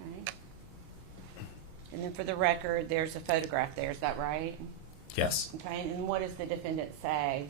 Okay. And then for the record, there's a photograph there, is that right? Yes. Okay, and what does the defendant say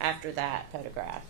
after that photograph?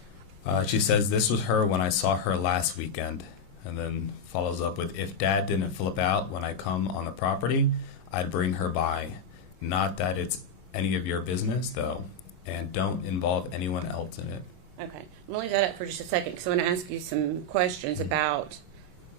She says, this was her when I saw her last weekend, and then follows up with, if Dad didn't flip out when I come on the property, I'd bring her by. Not that it's any of your business, though, and don't involve anyone else in it. Okay, I'm going to leave that up for just a second because I want to ask you some questions about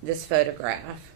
this photograph.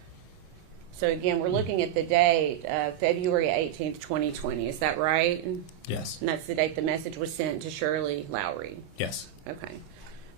So again, we're looking at the date, February 18th, 2020. Is that right? Yes. And that's the date the message was sent to Shirley Lowry. Yes. Okay.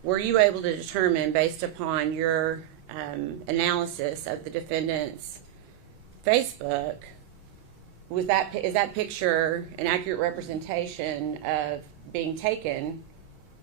Were you able to determine, based upon your analysis of the defendant's Facebook, is that picture an accurate representation of being taken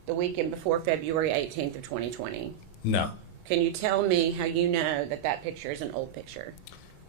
the weekend before February 18th of 2020? No. Can you tell me how you know that that picture is an old picture?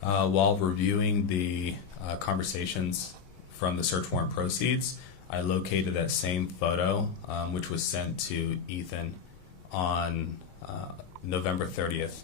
While reviewing the conversations from the search warrant proceeds, I located that same photo, which was sent to Ethan on November 30th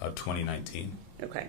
of 2019. Okay.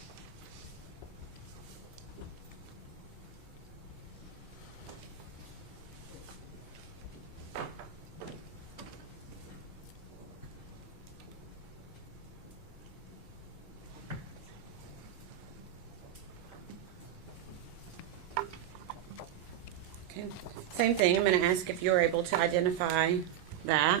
Okay. Same thing. I'm going to ask if you're able to identify that.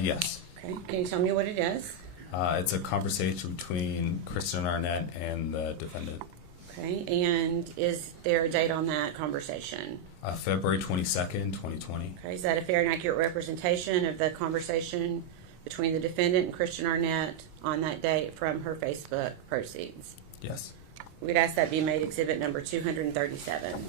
Yes. Okay. Can you tell me what it is? It's a conversation between Kristen Arnett and the defendant. Okay. And is there a date on that conversation? February 22nd, 2020. Okay. Is that a fair and accurate representation of the conversation between the defendant and Kristen Arnett on that date from her Facebook proceeds? Yes. We'd ask that be made exhibit number 237.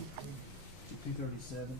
237.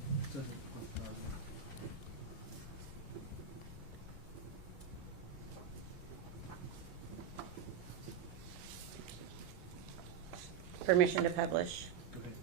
Permission to publish. Go ahead.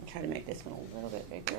I'll try to make this one a little bit bigger.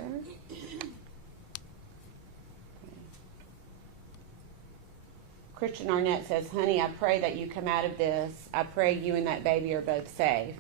Christian Arnett says, honey, I pray that you come out of this. I pray you and that baby are both safe.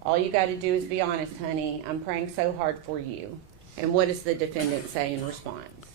All you got to do is be honest, honey. I'm praying so hard for you. And what does the defendant say in response?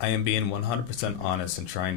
I am being 100% honest and trying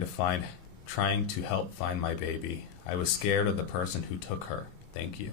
to help find my baby. I was scared of the person who took her. Thank you.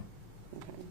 Okay.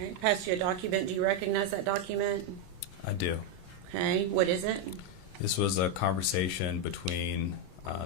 Okay, passed you a document. Do you recognize that document? I do. Okay, what is it? This was a conversation between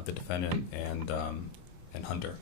the defendant and Hunter.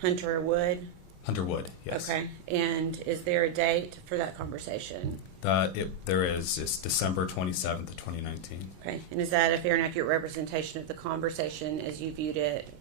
Hunter Wood? Hunter Wood, yes. Okay, and is there a date for that conversation? There is. It's December 27th of 2019. Okay, and is that a fair and accurate representation of the conversation as you viewed it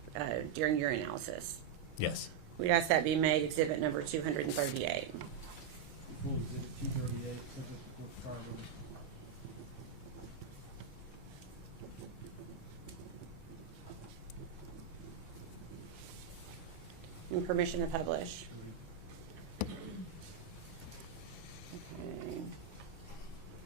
during your analysis? Yes. We'd ask that be made exhibit number 238. Full exhibit 238, subject to court trial. And permission to publish. Okay.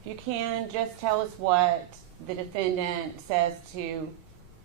If you can, just tell us what the defendant says to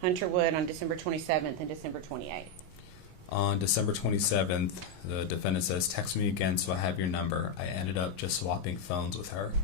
Hunter Wood on December 27th and December 28th. On December 27th, the defendant says, "Text me again so I have your number. I ended up just swapping phones with her."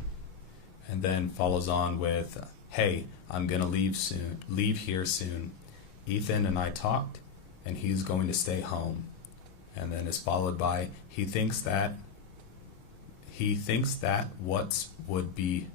And then follows on with, "Hey, I'm going to leave here soon. Ethan and I talked, and he's going to stay home." And then is followed by, he thinks that what would be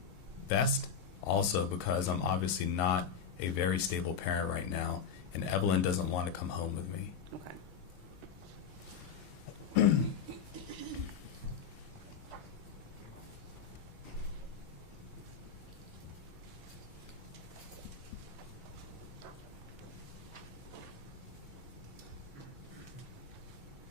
best, also because I'm obviously not a very stable parent right now, and Evelyn doesn't want to come home with me. Okay.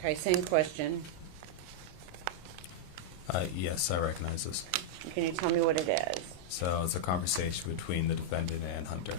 Okay, same question. Yes, I recognize this. Can you tell me what it is? So it's a conversation between the defendant and Hunter.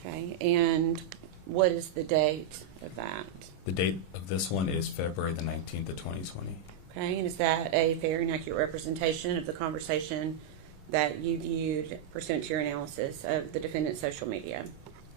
Okay, and what is the date of that? The date of this one is February the 19th of 2020. Okay, and is that a fair and accurate representation of the conversation that you viewed pursuant to your analysis of the defendant's social media?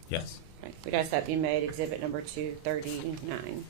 Yes. Okay, we'd ask that be made exhibit number 239.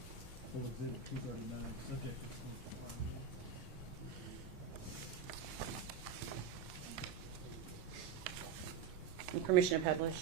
Full exhibit 239, subject to court trial. And permission to publish.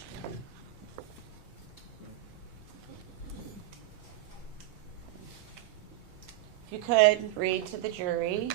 If you could, read to the jury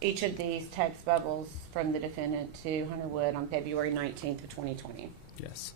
each of these text bubbles from the defendant to Hunter Wood on February 19th of 2020. Yes.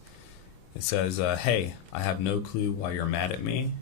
It says, "Hey, I have no clue why you're mad at me,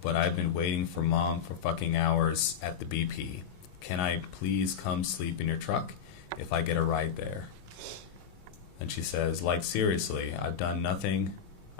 but I've been waiting for Mom for fucking hours at the BP. Can I please come sleep in your truck if I get a ride there?" And she says, "Like, seriously, I've done nothing.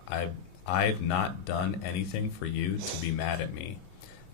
I've not done anything for you to be mad at me.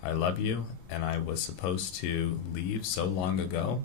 I love you, and I was supposed to leave so long ago,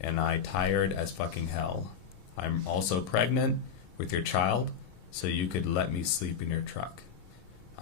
and I tired as fucking hell. I'm also pregnant with your child, so you could let me sleep in your truck.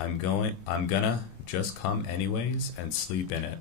I'm gonna just come anyways and sleep in it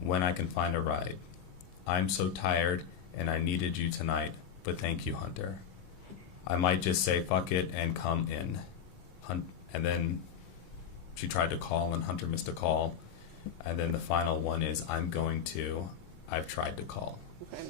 when I can find a ride. I'm so tired and I needed you tonight, but thank you, Hunter. I might just say fuck it and come in. And then she tried to call and Hunter missed a call. And then the final one is I've tried to call. Okay.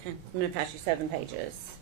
Okay, I'm going to pass you 7 pages.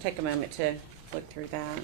Take a moment to look through that.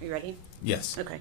Are you ready? Yes. Okay.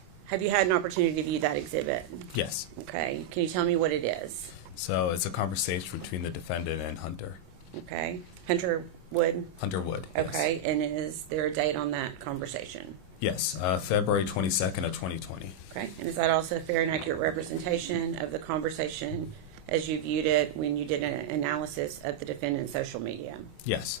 Have you had an opportunity to view that exhibit? Yes. Okay. Can you tell me what it is? So it's a conversation between the defendant and Hunter. Okay. Hunter Wood? Hunter Wood. Yes. Okay. And is there a date on that conversation? Yes. February 22nd of 2020. Okay. And is that also a fair and accurate representation of the conversation as you viewed it when you did an analysis of the defendant's social media? Yes.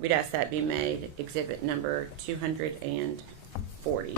We'd ask that be made exhibit number 240. He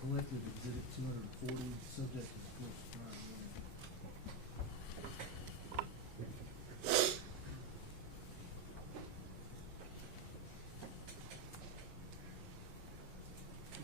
collected exhibit 240, subject to the court's trial.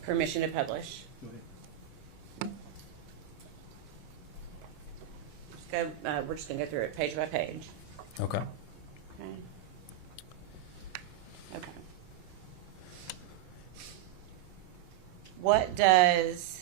Permission to publish. Go ahead. We're just going to go through it page by page. Okay. Okay. Okay. What does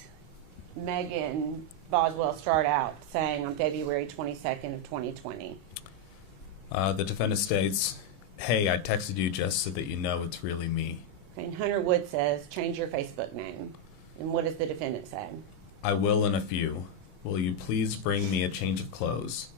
Megan Boswell start out saying on February 22nd of 2020? The defendant states, "Hey, I texted you just so that you know it's really me." And Hunter Wood says, change your Facebook name. And what does the defendant say? "I will in a few. Will you please bring me a change of clothes?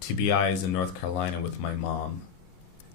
TBI is in North Carolina with my mom.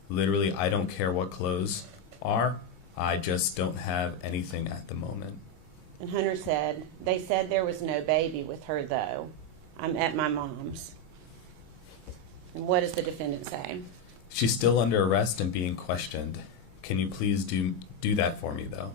Literally, I don't care what clothes are. I just don't have anything at the moment." And Hunter said, they said there was no baby with her though. I'm at my mom's. And what does the defendant say? She's still under arrest and being questioned. Can you please do that for me, though?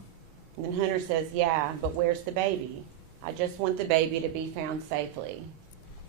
And then Hunter says, yeah, but where's the baby? I just want the baby to be found safely.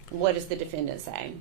And what does the defendant say?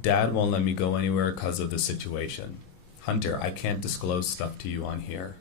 Dad won't let me go anywhere because of the situation. Hunter, I can't disclose stuff to you on here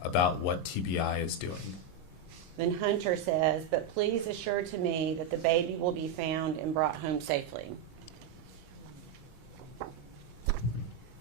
about what TBI is doing. Then Hunter says, but please assure to me that the baby will be found and brought home safely.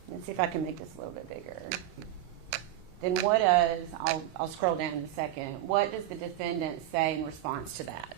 Let's see if I can make this a little bit bigger. Then what does, I'll scroll down in a second, what does the defendant say in response to that?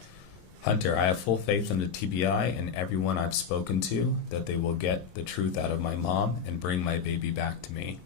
Hunter, I have full faith in the TBI and everyone I've spoken to that they will get the truth out of my mom and bring my baby back to me.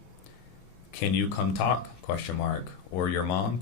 Can you come talk? ? Or your mom? ?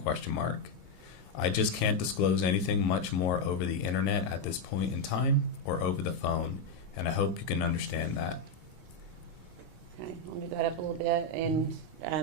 I just can't disclose anything much more over the internet at this point in time or over the phone, and I hope you can understand that. Okay, I'll move that up a little bit, and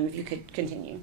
if you could continue.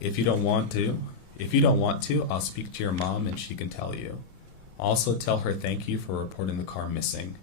If you don't want to, I'll speak to your mom and she can tell you. Also tell her thank you for reporting the car missing.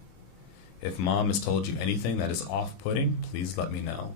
If mom has told you anything that is off-putting, please let me know.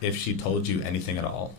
If she told you anything at all.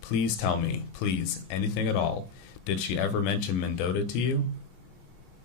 Please tell me, please, anything at all. Did she ever mention Mendota to you?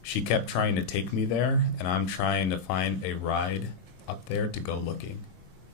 She kept trying to take me there, and I'm trying to find a ride up there to go looking.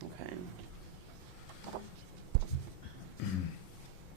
Okay. Oh,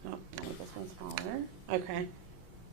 I'll make this one smaller. Okay.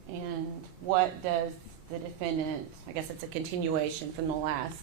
And what does the defendant, I guess it's a continuation from the last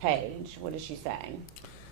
page, what is she saying?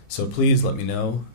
So please let me know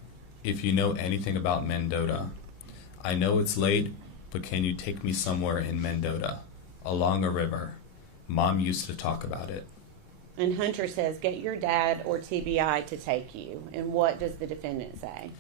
if you know anything about Mendota. I know it's late, but can you take me somewhere in Mendota, along a river? Mom used to talk about it. And Hunter says, get your dad or TBI to take you. And what does the defendant say?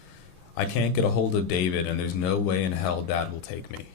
I can't get a hold of David, and there's no way in hell Dad will take me.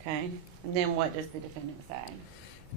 Okay. And then what does the defendant say?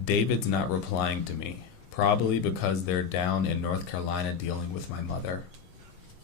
David's not replying to me, probably because they're down in North Carolina dealing with my mother.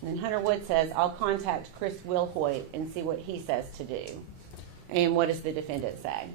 And then Hunter Wood says, I'll contact Chris Wilhoit and see what he says to do. And what does the defendant say?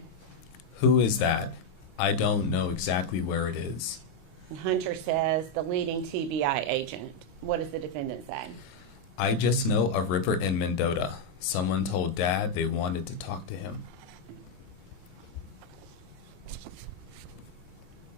Who is that? I don't know exactly where it is. And Hunter says, the leading TBI agent. What does the defendant say? I just know a river in Mendota. Someone told Dad they wanted to talk to him.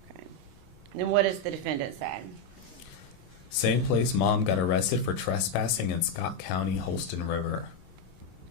Okay. And then what does the defendant say? Same place Mom got arrested for trespassing in Scott County, Holston River.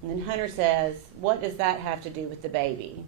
And then Hunter says, what does that have to do with the baby?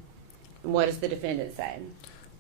And what does the defendant say?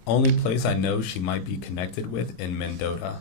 Only place I know she might be connected with in Mendota.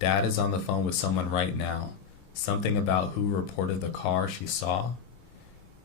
Dad is on the phone with someone right now. Something about who reported the car she saw.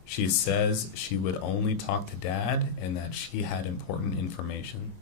She says she would only talk to Dad and that she had important information.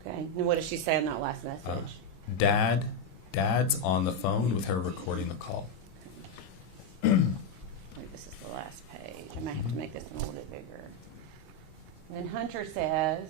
Okay. And what does she say on that last message? Dad's on the phone with her recording the call. This is the last page. I might have to make this one a little bit bigger. And then Hunter says,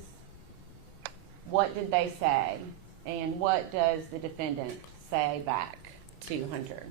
what did they say? And what does the defendant say back to Hunter?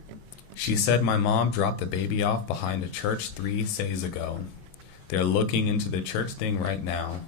She said my mom dropped the baby off behind a church 3 days ago. They're looking into the church thing right now.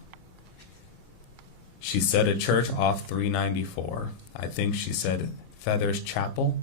She said a church off 394. I think she said Feathers Chapel.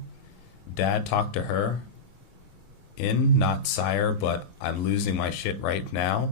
Dad talked to her. Not sire, but I'm losing my shit right now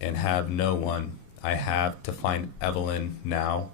and have no one. I have to find Evelyn now.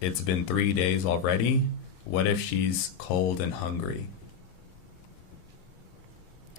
It's been 3 days already. What if she's cold and hungry?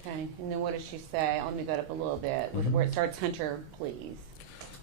Okay, and then what does she say? Let me go up a little bit with where it starts. Hunter, please.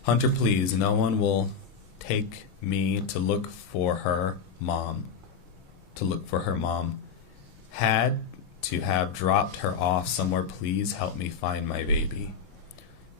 Hunter, please. No one will take me to look for her mom. Had to have dropped her off somewhere. Please help me find my baby.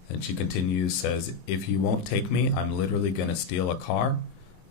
And she continues, says, if you won't take me, I'm literally going to steal a car.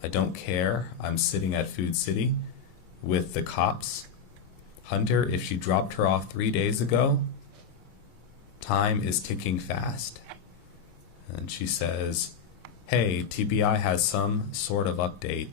I don't care. I'm sitting at Food City with the cops. Hunter, if she dropped her off 3 days ago, time is ticking fast. And she says, hey, TBI has some sort of update.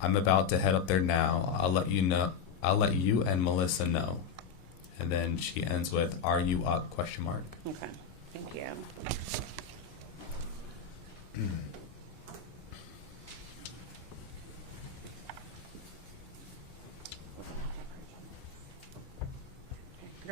I'm about to head up there now. I'll let you know. I'll let you and Melissa know. And then she ends with, are you up? ? Okay, thank you.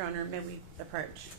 Your Honor, may we approach?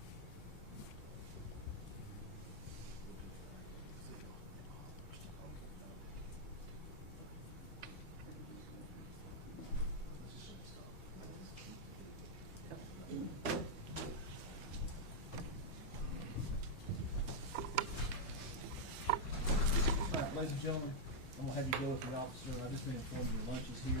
Ladies and gentlemen, I'm gonna have you go with the officer. I've just been informed your lunch is here.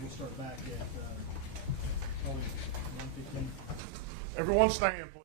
We'll start back at, probably 1:15. Everyone stand, please.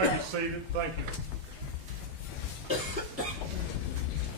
Take it seated. Thank you.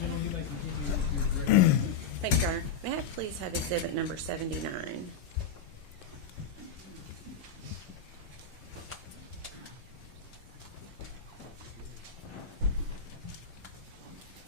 Gentlemen, you may continue with your direct. Thanks, Your Honor. May I please have exhibit number 79?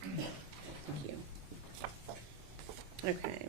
Thank you. Okay.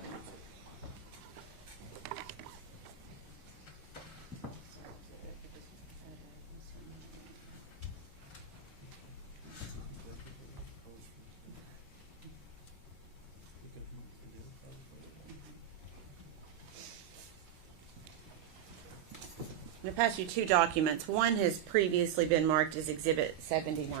I'm going to pass you two documents. One has previously been marked as Exhibit 79.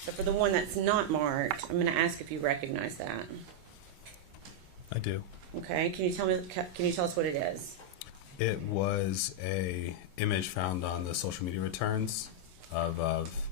So for the one that's not marked, I'm going to ask if you recognize that. I do. Okay, can you tell us what it is? It was a image found on the social media returns of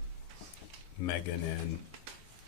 Megan and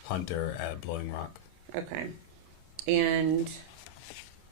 Hunter at Blowing Rock. Okay. And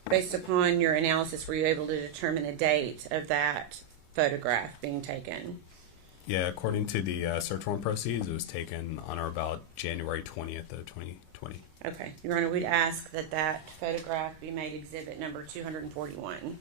based upon your analysis, were you able to determine a date of that photograph being taken? Yeah, according to the search warrant proceeds, it was taken on or about January 20th of 2020. Okay. Your Honor, we'd ask that that photograph be made exhibit number 241.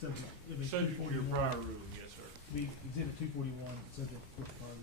Subject to your prior ruling, yes, sir. Be exhibit 241, subject to court further.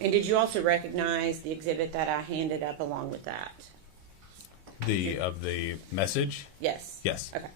And did you also recognize the exhibit that I handed up along with that? Of the message? Yes. Yes. Okay.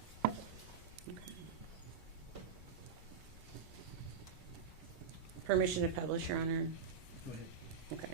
Permission to publish, Your Honor? Go ahead. Okay.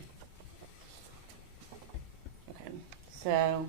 Okay. So,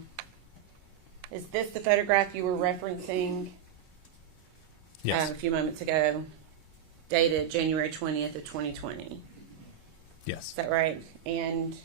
is this the photograph you were referencing Yes. a few moments ago, dated January 20th of 2020? Yes. Is that right? And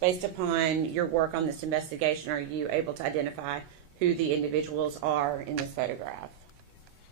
based upon your work on this investigation, are you able to identify who the individuals are in this photograph?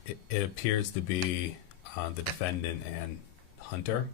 It appears to be the defendant and Hunter.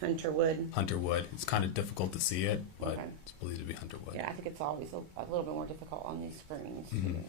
Hunter Wood? Hunter Wood. It's kind of difficult to see it, but Okay. it's believed to be Hunter Wood. Yeah, I think it's always a little bit more difficult on these screens. Mhm.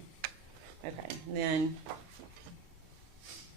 Okay, and then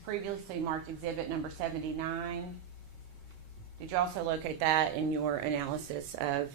previously marked exhibit number 79. Did you also locate that in your analysis of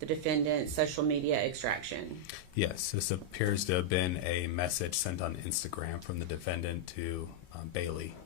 the defendant's social media extraction? Yes, this appears to have been a message sent on Instagram from the defendant to Bailey.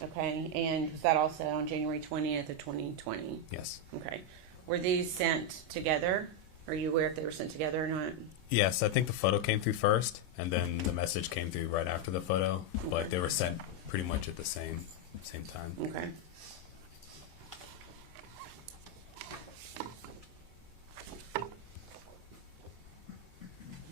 Okay, and was that also on January 20th of 2020? Yes. Okay. Were these sent together? Are you aware if they were sent together or not? Yes, I think the photo came through first, and then the message came through right after the photo, but they were sent pretty much at the same time. Okay.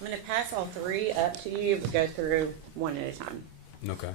I'm going to pass all three up to you, but go through one at a time. Okay.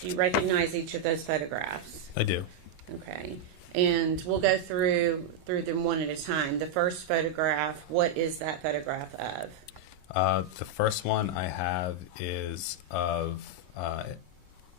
Do you recognize each of those photographs? I do. Okay. And we'll go through them one at a time. The first photograph, what is that photograph of? The first one I have is of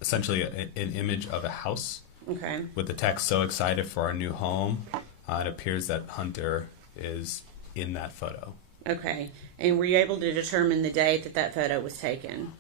essentially an image of a house Okay. with the text, "So excited for our new home." It appears that Hunter is in that photo. Okay. And were you able to determine the date that that photo was taken?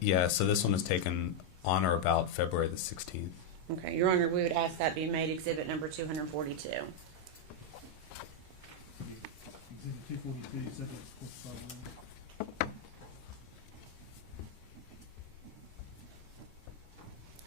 Yeah, so this one was taken on or about February the 16th. Okay. Your Honor, we would ask that be made exhibit number 242. Exhibit 242, subject to court further.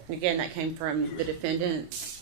And again, that came from the defendant's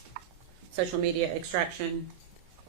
social media extraction?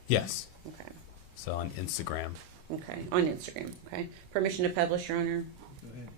Yes. Okay. So on Instagram. Okay. On Instagram. Okay. Permission to publish, Your Honor? Go ahead.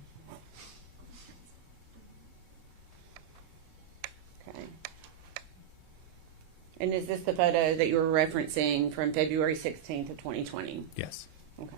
And is this the photo that you were referencing from February 16th of 2020? Yes. Okay.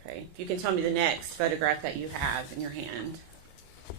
Okay. If you can tell me the next photograph that you have in your hand.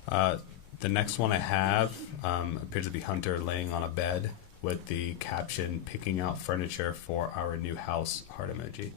The next one I have appears to be Hunter laying on a bed with the caption, "Picking out furniture for our new house," heart emoji.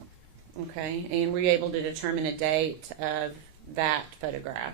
Okay. And were you able to determine a date of that photograph?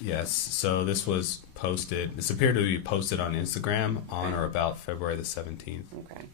Yes, so this was posted, this appeared to be posted on Instagram on or about February the 17th. Okay.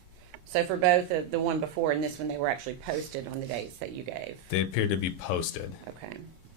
So for both the one before and this one, they were actually posted on the dates that you gave? They appear to be posted, Okay.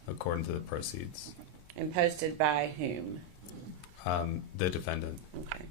according to the proceeds. And posted by whom? The defendant. Okay.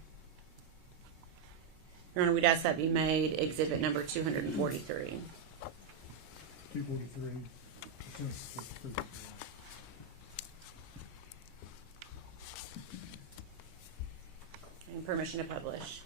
Your Honor, we'd ask that be made exhibit number 243. 243. And permission to publish.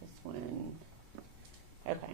This one. Okay.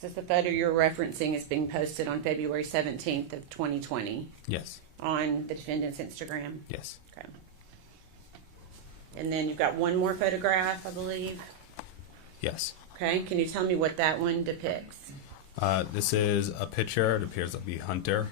So the photo you're referencing is being posted on February 17th of 2020 Yes, on the defendant's Instagram. yes. Okay. And then you've got one more photograph, I believe. Yes. Okay. Can you tell me what that one depicts? This is a picture. It appears to be Hunter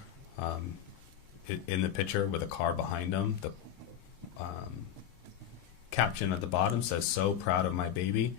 in the picture with a car behind him. The caption at the bottom says, "So proud of my baby!"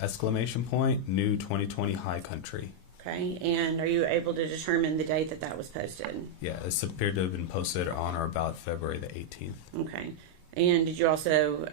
Exclamation point. New 2020 High Country. Okay. And are you able to determine the date that that was posted? Yeah, this appeared to have been posted on or about February the 18th. Okay. And did you also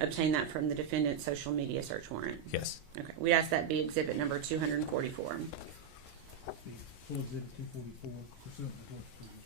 obtain that from the defendant's social media search warrant? Yes. Okay. We ask that be exhibit number 244. Full exhibit 244, pursuant to court's position.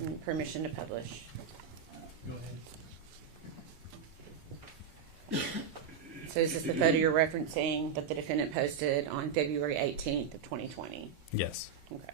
And permission to publish. Go ahead. So is this the photo you're referencing that the defendant posted on February 18th of 2020? Yes. Okay.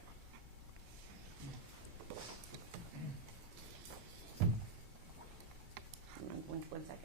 One second.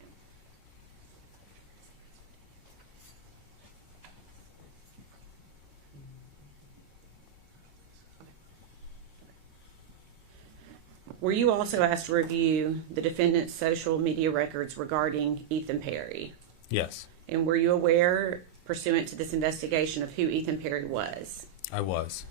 Were you also asked to review the defendant's social media records regarding Ethan Perry? Yes, And were you aware, pursuant to this investigation, of who Ethan Perry was? I was.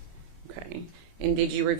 Okay. And did you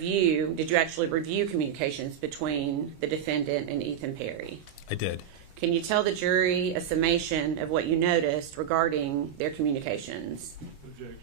actually review communications between the defendant and Ethan Perry? I did. Can you tell the jury a summation of what you noticed regarding their communications? Objection.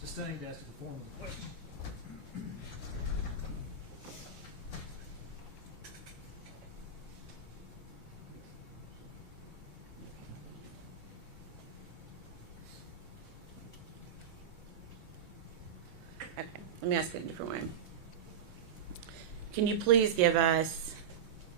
Sustained as to the form of the question. Okay, let me ask it a different way. Can you please give us,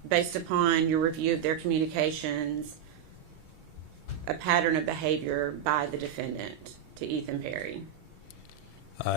based upon your review of their communications, a pattern of behavior by the defendant to Ethan Perry?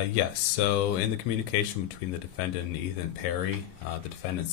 Yes. So in the communication between the defendant and Ethan Perry, the defendant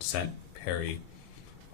sent Perry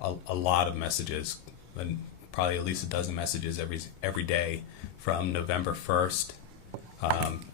a lot of messages, and probably at least a dozen messages every day from November 1st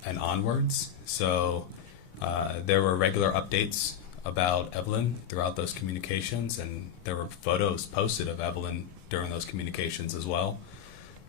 and onwards. So there were regular updates about Evelyn throughout those communications, and there were photos posted of Evelyn during those communications as well.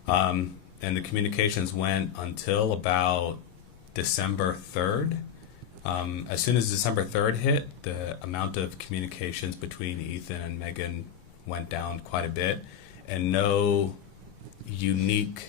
And the communications went until about December 3rd. As soon as December 3rd hit, the amount of communications between Ethan and Megan went down quite a bit, and no unique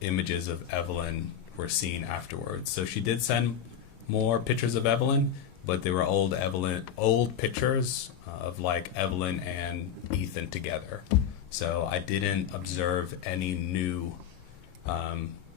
images of Evelyn were seen afterwards. So she did send more pictures of Evelyn, but they were old pictures of like Evelyn and Ethan together. So I didn't observe any new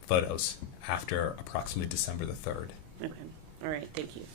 photos after approximately December the 3rd. Okay. All right. Thank you.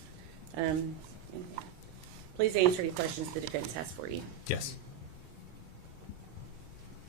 Please answer any questions the defense has for you. Yes.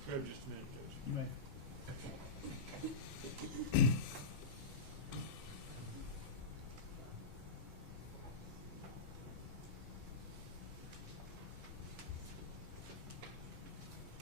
Grab just a minute, Judge. You may.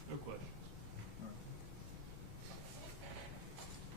No questions. All right.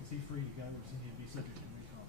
Is he free to go, or does he need to be subject to recall?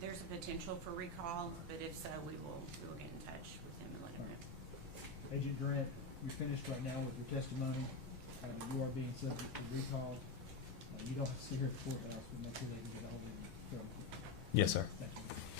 There's a potential for recall, but if so, we will get in touch with him and let him know. Agent Grant, you're finished right now with your testimony. You are being subject to recall. You don't have to sit here at the courthouse, but make sure they can get a hold of you fairly quick. Yes, sir.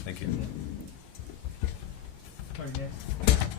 Thank you. Thank you. Attorney next.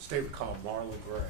State would call Marla Gray.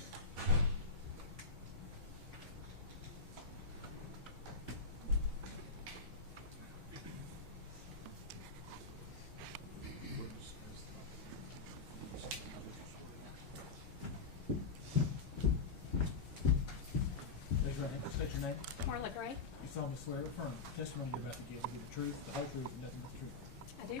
State your name. Marla Gray. You solemnly swear or affirm the testimony you're about to give will be the truth, the whole truth, and nothing but the truth. I do.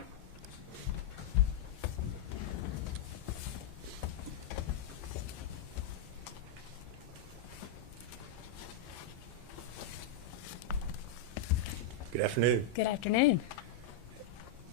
Good afternoon. Good afternoon.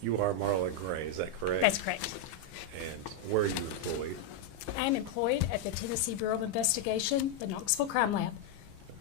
You are Marla Gray, is that correct? That's correct. And where are you employed? I am employed at the Tennessee Bureau of Investigation, the Knoxville Crime Lab.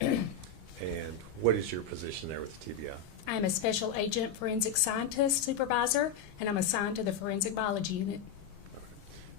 And what is your position there with the TBI? I am a special agent forensic scientist supervisor, and I'm assigned to the forensic biology unit.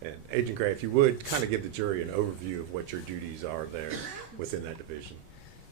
And Agent Gray, if you would, kind of give the jury an overview of what your duties are there within that division.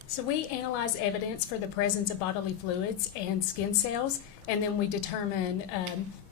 So we analyze evidence for the presence of bodily fluids and skin cells, and then we determine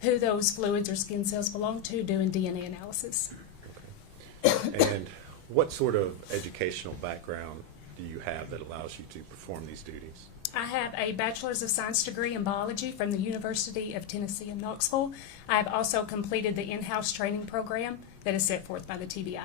who those fluids or skin cells belong to, doing DNA analysis. Okay. And what sort of educational background do you have that allows you to perform these duties? I have a Bachelor's of Science degree in biology from the University of Tennessee in Knoxville. I have also completed the in-house training program that is set forth by the TBI.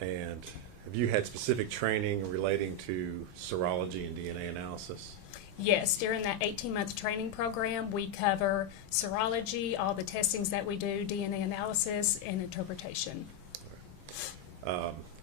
And have you had specific training relating to serology and DNA analysis? Yes, during that 18-month training program, we cover serology, all the testings that we do, DNA analysis, and interpretation.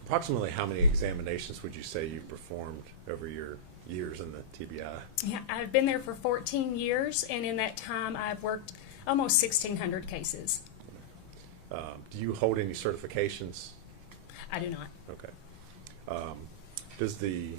Approximately how many examinations would you say you've performed over your years in the TBI? Yeah, I've been there for 14 years, and in that time, I've worked almost 1,600 cases. Do you hold any certifications? I do not. Okay. Does the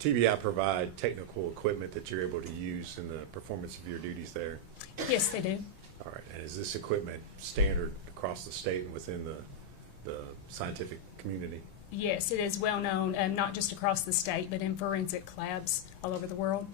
TBI provide technical equipment that you're able to use in the performance of your duties there? Yes, they do. All right. And is this equipment standard across the state and within the scientific community? Yes, it is well known, not just across the state, but in forensic labs all over the world.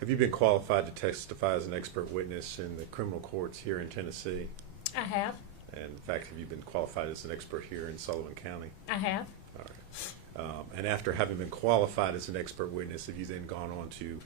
Have you been qualified to testify as an expert witness in the criminal courts here in Tennessee? I have. And in fact, have you been qualified as an expert here in Sullivan County? I have. All right. And after having been qualified as an expert witness, have you then gone on to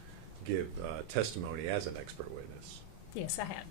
give testimony as an expert witness? Yes, I have.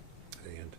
And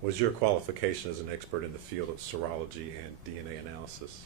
was your qualification as an expert in the field of serology and DNA analysis?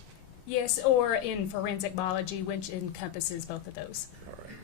Yes, or in forensic biology, which encompasses both of those. All right.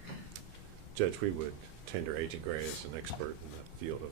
Judge, we would tender Agent Gray as an expert in the field of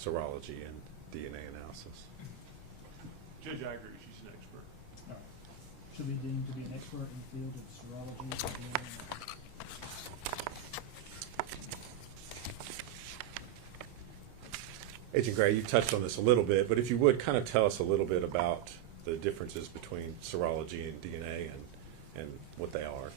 serology and DNA analysis. Judge, I agree, she's an expert. All right. Should be deemed to be an expert in the field of serology and DNA analysis. Agent Gray, you touched on this a little bit, but if you would kind of tell us a little bit about the differences between serology and DNA and what they are.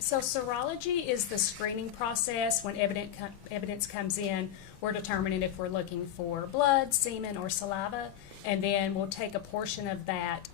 So serology is the screening process. When evidence comes in, we're determining if we're looking for blood, semen, or saliva, and then we'll take a portion of that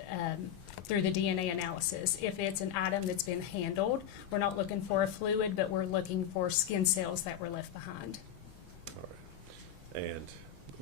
through the DNA analysis. If it's an item that's been handled, we're not looking for a fluid, but we're looking for skin cells that were left behind. All right. And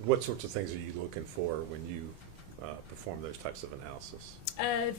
what sorts of things are you looking for when you perform those types of analysis?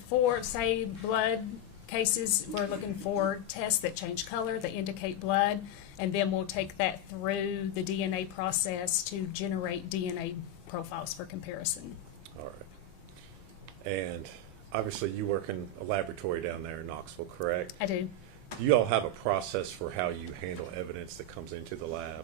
For, say, blood cases, we're looking for tests that change color, that indicate blood, and then we'll take that through the DNA process to generate DNA profiles for comparison. All right. And obviously you work in a laboratory down there in Knoxville, correct? I do. Do you all have a process for how you handle evidence that comes into the lab?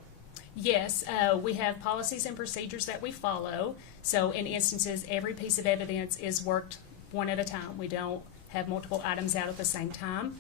Yes, we have policies and procedures that we follow. So in instances, every piece of evidence is worked one at a time. We don't have multiple items out at the same time.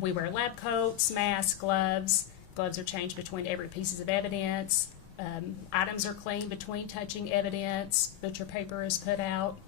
We wear lab coats, masks, gloves. Gloves are changed between every piece of evidence. Items are cleaned between touching evidence. Butcher paper is put out.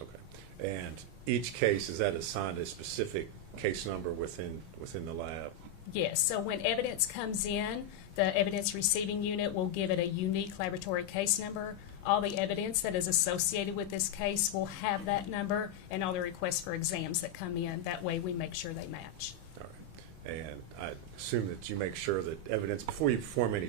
Okay. And each case, is that assigned a specific case number within the lab? Yes, so when evidence comes in, the evidence receiving unit will give it a unique laboratory case number. All the evidence that is associated with this case will have that number, and all the requests for exams that come in. That way we make sure they match. All right. And I assume that you make sure that evidence, before you perform any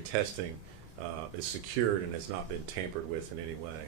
testing, is secured and has not been tampered with in any way.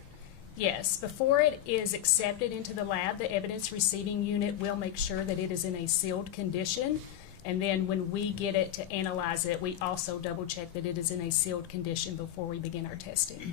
Yes, before it is accepted into the lab, the evidence receiving unit will make sure that it is in a sealed condition. And then when we get it to analyze it, we also double check that it is in a sealed condition before we begin our testing.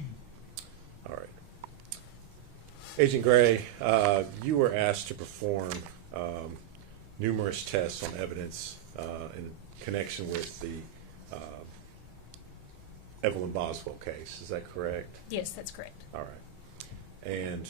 All right. Agent Gray, you were asked to perform numerous tests on evidence in connection with the Evelyn Boswell case. Is that correct? Yes, that's correct. All right. And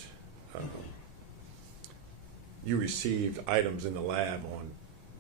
you received items in the lab on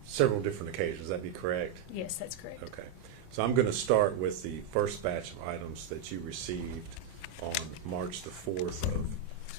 several different occasions. That be correct? Yes, that's correct. Okay. So I'm going to start with the first batch of items that you received on March the 4th of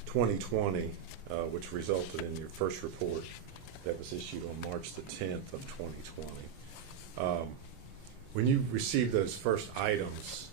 2020, which resulted in your first report that was issued on March the 10th of 2020. When you received those first items,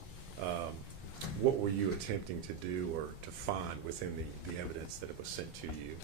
what were you attempting to do or to find within the evidence that it was sent to you?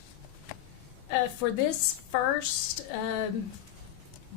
For this first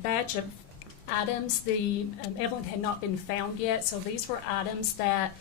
batch of items, the Evelyn had not been found yet, so these were items that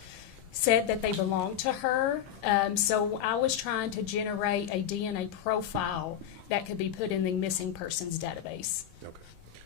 said that they belonged to her. So I was trying to generate a DNA profile that could be put in the missing persons database. Okay.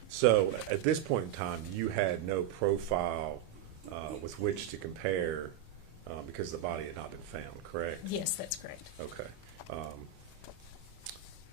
So at this point in time, you had no profile with which to compare because the body had not been found, correct? Yes, that's correct. Okay.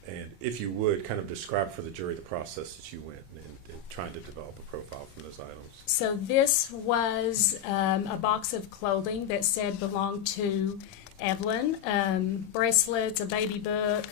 And if you would, kind of describe for the jury the process that you went in trying to develop a profile from those items. So this was a box of clothing that said belonged to Evelyn, bracelets, a baby book,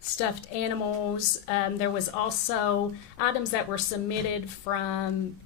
stuffed animals. There was also items that were submitted from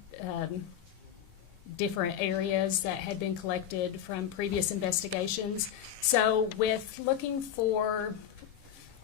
different areas that had been collected from previous investigations. So with looking for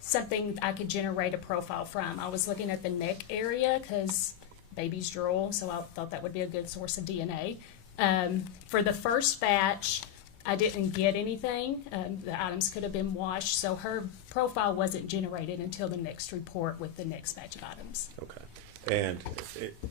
something I could generate a profile from, I was looking at the neck area because babies drool, so I thought that would be a good source of DNA. For the first batch, I didn't get anything. The items could have been washed, so her profile wasn't generated until the next report with the next batch of items. Okay. And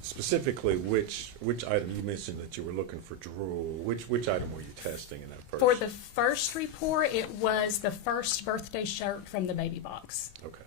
specifically, which item you mentioned that you were looking for drool? Which item were you testing in that first? For the first report, it was the first birthday shirt from the baby box. Okay.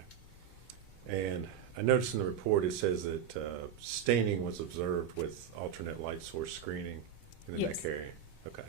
And I noticed in the report it says that staining was observed with alternate light source screening in the neck area. Okay.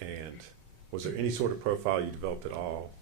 And was there any sort of profile you developed at all?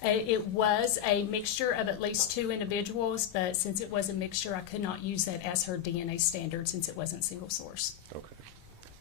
It was a mixture of at least two individuals, but since it was a mixture, I could not use that as her DNA standard since it wasn't single source. Okay.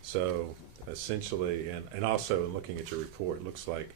So essentially, and also in looking at your report, it looks like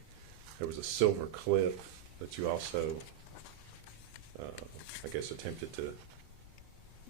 there was a silver clip that you also, I guess, attempted to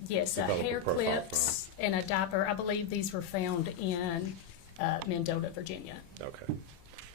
Yes, develop hair a profile clips and a diaper. I believe these were found in Mendota, Virginia. Okay.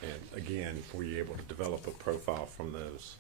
And again, were you able to develop a profile from those?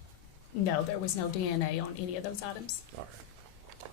No, there was no DNA on any of those items. All right.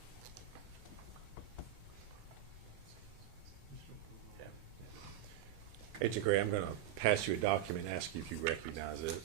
Agent Gray, I'm going to pass you a document and ask you if you recognize it.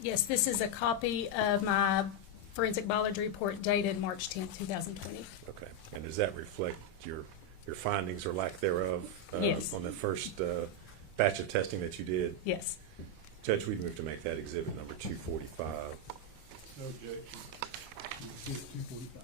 Yes, this is a copy of my forensic biology report dated March 10th, 2020. Okay. And does that reflect your findings or lack thereof Yes. on the first batch of testing that you did? Yes. Judge, we move to make that exhibit number 245. No objection. Exhibit 245.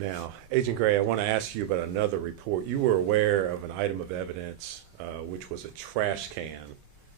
Now, Agent Gray, I want to ask you about another report. You were aware of an item of evidence, which was a trash can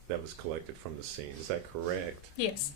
that was collected from the scene. Is that correct? Yes.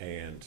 And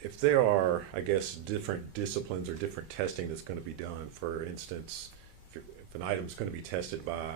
if there are, I guess, different disciplines or different testing that's going to be done, for instance, if an item is going to be tested by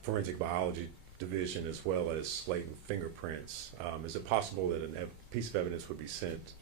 forensic biology division as well as latent fingerprints, is it possible that a piece of evidence would be sent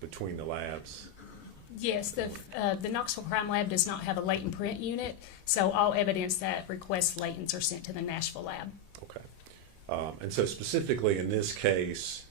between the labs? Yes, the Knoxville Crime Lab does not have a latent print unit, so all evidence that requests latents are sent to the Nashville lab. Okay. And so specifically in this case,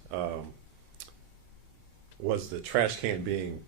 was the trash can being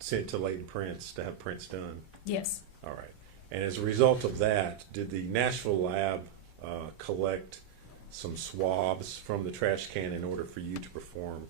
sent to latent prints to have prints done? Yes. All right. And as a result of that, did the Nashville lab collect some swabs from the trash can in order for you to perform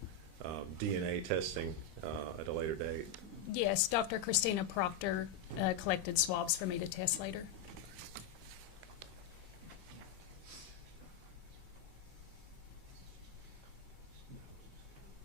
DNA testing at a later date? Yes, Dr. Christina Proctor collected swabs for me to test later.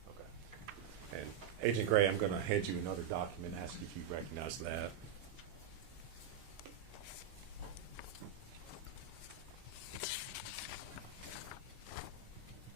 Okay. And Agent Gray, I'm going to hand you another document and ask if you recognize that.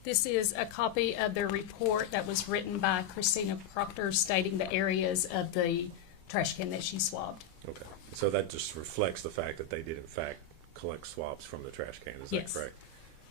This is a copy of the report that was written by Christina Proctor stating the areas of the trash can that she swabbed. Okay. So that just reflects the fact that they did in fact collect swabs from the trash can. Is Yes. that correct?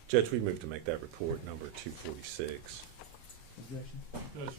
Judge, we move to make that report number 246. Objection? No, sir.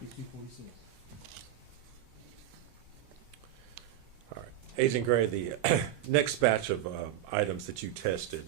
Be 246. All right. Agent Gray, the next batch of items that you tested,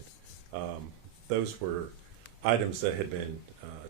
those were items that had been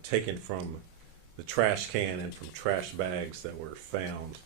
taken from the trash can and from trash bags that were found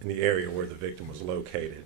in the area where the victim was located.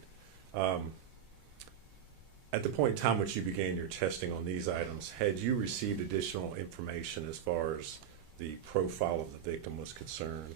At the point in time which you began your testing on these items, had you received additional information as far as the profile of the victim was concerned?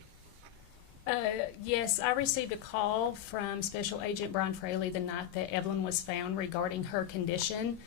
Yes, I received a call from Special Agent Brian Fraley the night that Evelyn was found regarding her condition,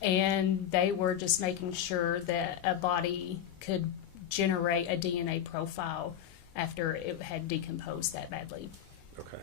and they were just making sure that a body could generate a DNA profile after it had decomposed that badly. Okay.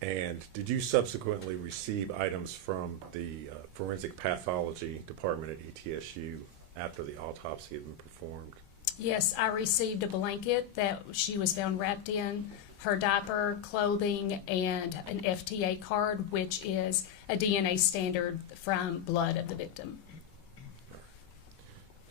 And did you subsequently receive items from the forensic pathology department at ETSU after the autopsy had been performed? Yes, I received a blanket that she was found wrapped in, her diaper, clothing, and an FTA card, which is a DNA standard from blood of the victim.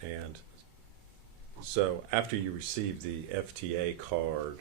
And so after you received the FTA card,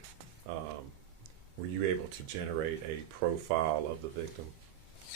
were you able to generate a profile of the victim?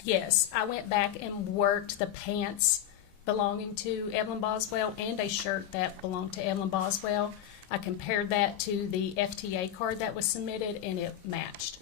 Yes, I went back and worked the pants belonging to Evelyn Boswell and a shirt that belonged to Evelyn Boswell. I compared that to the FTA card that was submitted, and it matched.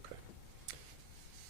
Okay.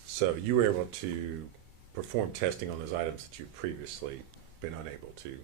So you were able to perform testing on those items that you've previously been unable to?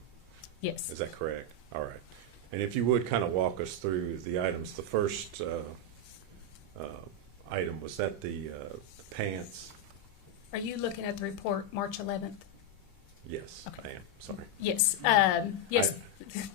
Yes. Is that correct? All right. And if you would kind of walk us through the items. The first item, was that the pants? Are you looking at the report March 11th? Yes, Okay. I am. Sorry. Yes. Yes.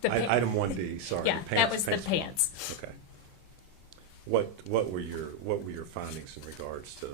Item 1D. Sorry. Yeah, the that was the pants. pants. Okay. What were your findings in regards to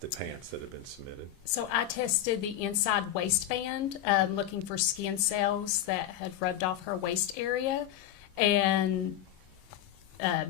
the the pants that have been submitted? So I tested the inside waistband, looking for skin cells that had rubbed off her waist area, and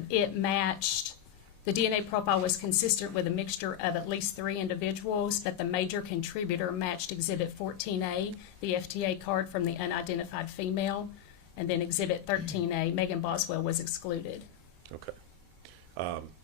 it matched. The DNA profile was consistent with a mixture of at least 3 individuals, but the major contributor matched Exhibit 14A, the FTA card from the unidentified female, and then Exhibit 13A, Megan Boswell, was excluded. Okay.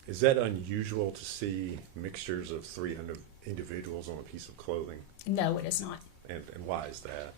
Is that unusual to see mixtures of 3 individuals on a piece of clothing? No, it is not. And why is that?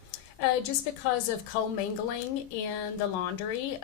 Just because of co-mingling in the laundry.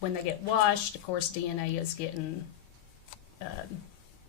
When they get washed, of course, DNA is getting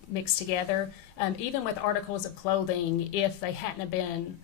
mixed together. Even with articles of clothing, if they hadn't have been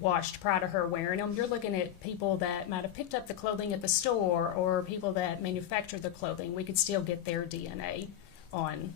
washed prior to her wearing them, you're looking at people that might have picked up the clothing at the store or people that manufactured the clothing. We could still get their DNA on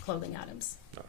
clothing items. All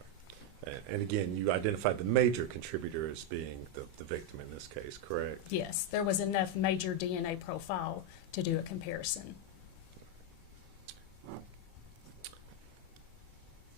right. And again, you identified the major contributor as being the victim in this case, correct? Yes, there was enough major DNA profile to do a comparison.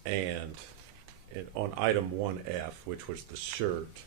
And on item 1F, which was the shirt,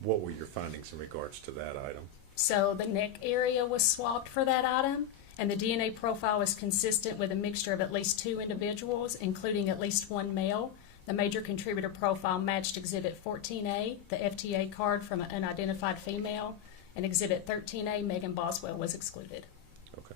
what were your findings in regards to that item? So the neck area was swabbed for that item, and the DNA profile was consistent with a mixture of at least 2 individuals, including at least 1 male. The major contributor profile matched Exhibit 14A, the FTA card from an unidentified female, and Exhibit 13A, Megan Boswell, was excluded. Okay.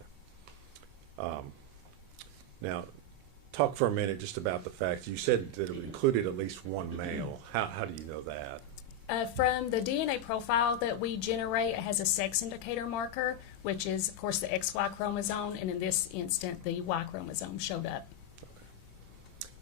Now, talk for a minute just about the fact you said that it included at least 1 male. How do you know that? From the DNA profile that we generate, it has a sex indicator marker, which is, of course, the XY chromosome, and in this instant, the Y chromosome showed up.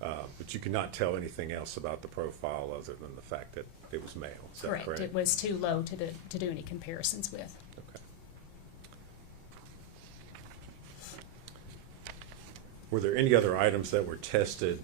Okay. But you cannot tell anything else about the profile other than the fact that it was male. Is that correct? It was too low to do any comparisons with. Okay. Were there any other items that were tested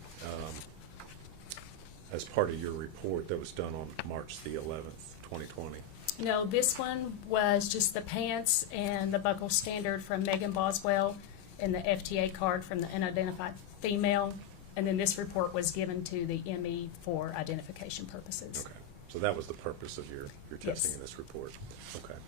as part of your report that was done on March the 11th, 2020? No, this one was just the pants and the buckle standard from Megan Boswell and the FTA card from the unidentified female. And then this report was given to the ME for identification purposes. Okay. So that was the purpose of your testing Yes. in this report. Okay.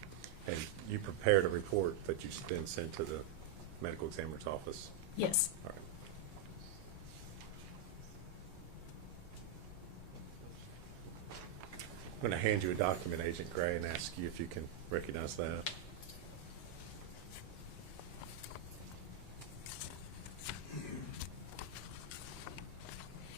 And you prepared a report that you then sent to the medical examiner's office? Yes. All right. I'm going to hand you a document, Agent Gray, and ask you if you can recognize that.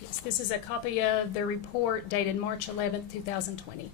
Yes, this is a copy of the report dated March 11th, 2020.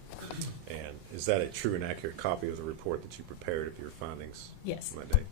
And is that a true and accurate copy of the report that you prepared of your findings? Yes. On that day?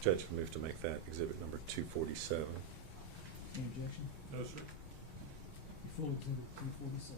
Judge, I move to make that exhibit number 247. Any objection? No, sir. Full exhibit 247.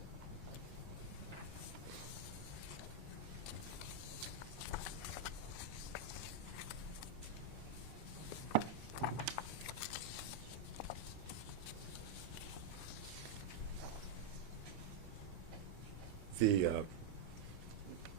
The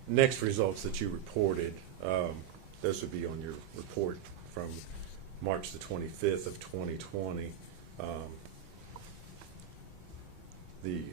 next results that you reported, those would be on your report from March the 25th of 2020. The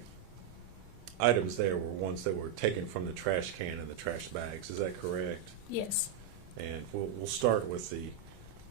items there were ones that were taken from the trash can and the trash bags. Is that correct? Yes. And we'll start with the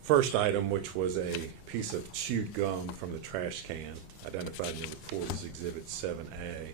first item, which was a piece of chewed gum from the trash can, identified in the report as Exhibit 7A.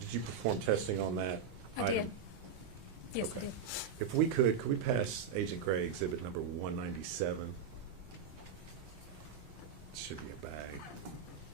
Did you perform testing on that I item? did. Yes, Okay. I did. If we could we pass Agent Gray exhibit number 197? It should be a bag,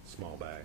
small bag.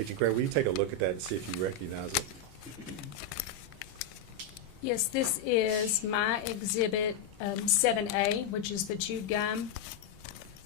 Agent Gray, will you take a look at that and see if you recognize it? Yes, this is my exhibit 7A, which is the chewed gum.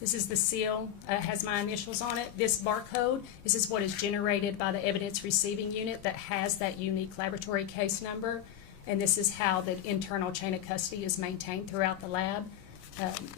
This is the seal, has my initials on it. This barcode, this is what is generated by the evidence receiving unit that has that unique laboratory case number. And this is how the internal chain of custody is maintained throughout the lab.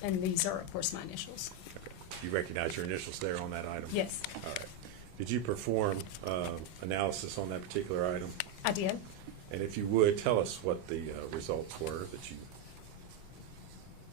And these are, of course, my initials. Okay. You recognize your initials there on that item? Yes. All right. Did you perform analysis on that particular item? I did. And if you would, tell us what the results were that you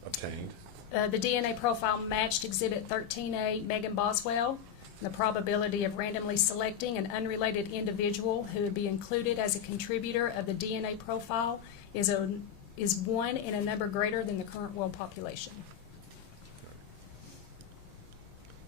obtained. The DNA profile matched Exhibit 13A, Megan Boswell. The probability of randomly selecting an unrelated individual who would be included as a contributor of the DNA profile is 1 in a number greater than the current world population.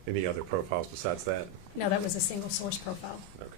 Any other profiles besides that? No, that was a single source profile. Okay.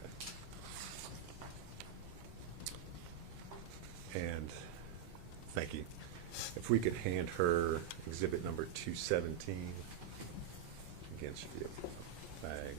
And thank you. If we could hand her exhibit number 217. Again, should be a bag.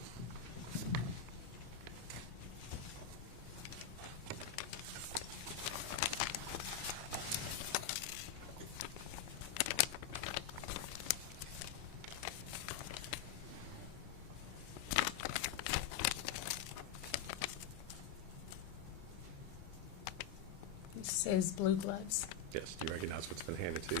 It says blue gloves. Yes, do you recognize what's been handed to you?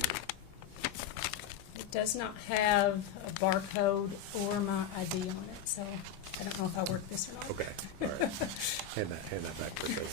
It does not have a barcode or my ID on it, so I don't know if I work this or not. Okay, all right. Hand that back for a second.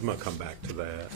I'm gonna come back to that.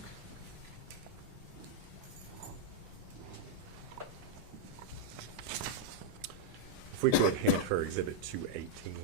If we could hand her exhibit 218.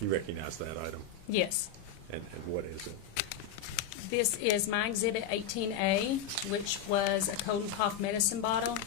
You recognize that item? Yes. And what is it? This is my Exhibit 18A, which was a cold and cough medicine bottle.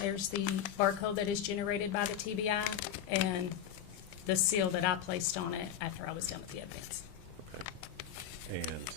There's the barcode that is generated by the TBI and the seal that I placed on it after I was done with the evidence. Okay. And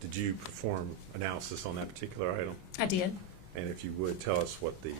did you perform analysis on that particular item? I did. And if you would, tell us what the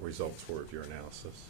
results were of your analysis.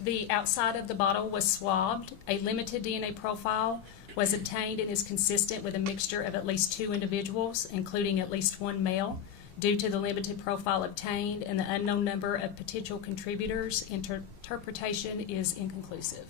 The outside of the bottle was swabbed. A limited DNA profile was obtained and is consistent with a mixture of at least 2 individuals, including at least 1 male. Due to the limited profile obtained and the unknown number of potential contributors, interpretation is inconclusive.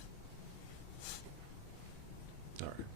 All right.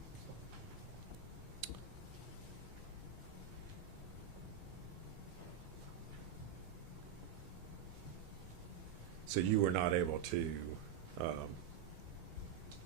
So you were not able to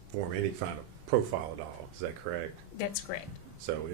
form any kind of profile at all, is that correct? That's correct. So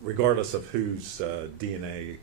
regardless of whose DNA,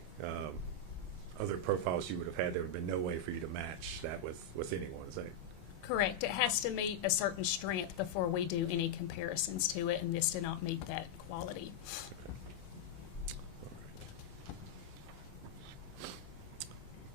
other profiles you would have had, there would have been no way for you to match that with anyone, is that? Correct. It has to meet a certain strength before we do any comparisons to it, and this did not meet that quality.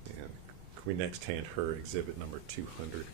And can we next hand her exhibit number 200?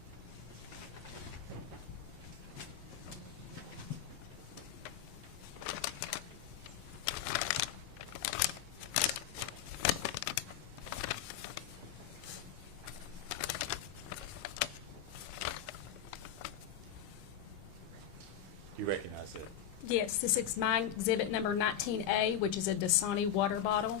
You recognize it? Yes, this is my exhibit number 19A, which is a Dasani water bottle.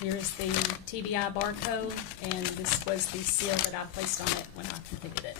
Here's the TBI barcode, and this was the seal that I placed on it when I completed it.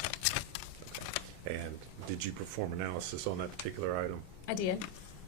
Okay. And did you perform analysis on that particular item? I did.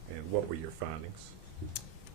And what were your findings?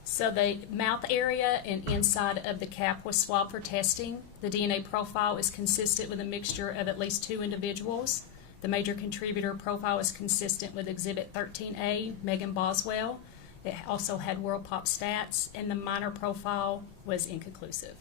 So the mouth area and inside of the cap was swabbed for testing. The DNA profile is consistent with a mixture of at least 2 individuals. The major contributor profile is consistent with Exhibit 13A, Megan Boswell. It also had World Pop stats, and the minor profile was inconclusive.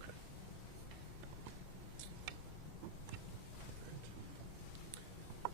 Okay.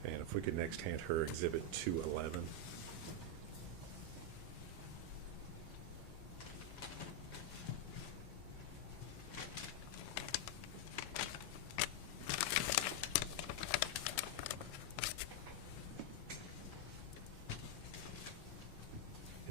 And if we could next hand her exhibit 211.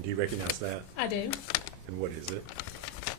Do you recognize that? I do. And what is it?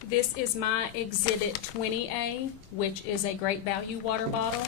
This is my Exhibit 20A, which is a great value water bottle.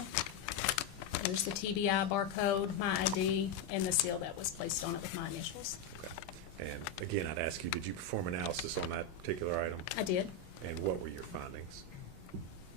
There's the TBI barcode, my ID, and the seal that was placed on it with my initials. Okay. And again, I'd ask you, did you perform analysis on that particular item? I did. And what were your findings?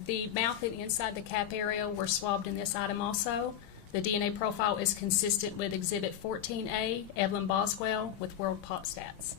The mouth and inside the cap area were swabbed in this item also. The DNA profile is consistent with Exhibit 14A, Evelyn Boswell, with World Pop Stats.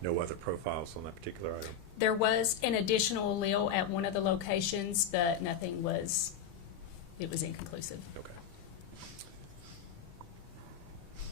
No other profiles on that particular item? There was an additional allele at one of the locations, but nothing was, it was inconclusive. Okay.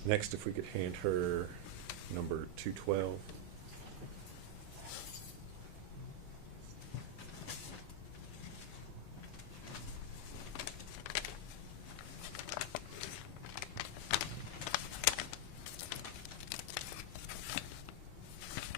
Next, if we could hand her number 212.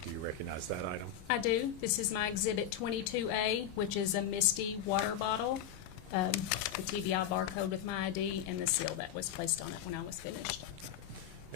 Do you recognize that item? I do. This is my Exhibit 22A, which is a Misty water bottle. The TBI barcode with my ID and the seal that was placed on it when I was finished.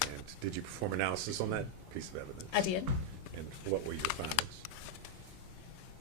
And did you perform analysis on that piece of evidence? I did. And what were your findings?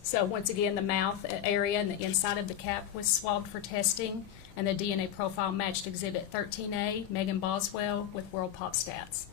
So once again, the mouth area and the inside of the cap was swabbed for testing, and the DNA profile matched Exhibit 13A, Megan Boswell, with World Pop Stats.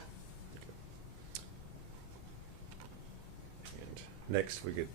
And next, we could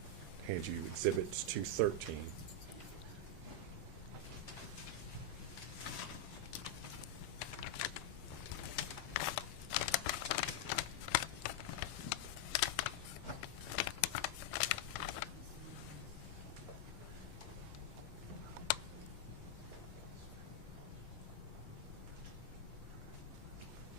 hand you Exhibits 213.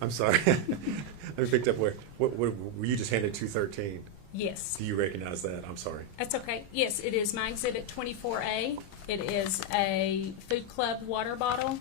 I'm sorry. I picked up what were you just handed 213? Yes. Do you recognize that? I'm sorry. That's okay. Yes, it is my Exhibit 24A. It is a Food Club water bottle.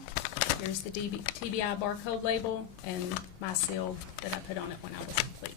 Here's the TBI barcode label and my seal that I put on it when I was complete.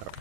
Okay.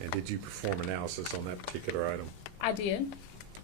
And did you perform analysis on that particular item? I did.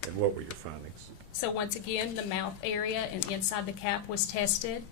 And what were your findings? So once again, the mouth area and inside the cap was tested.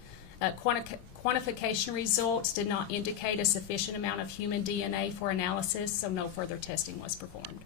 Quantification results did not indicate a sufficient amount of human DNA for analysis, so no further testing was performed.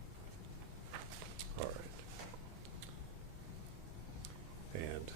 All right. And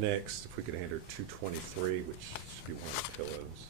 next, if we could hand her 223, which should be one of the pillows.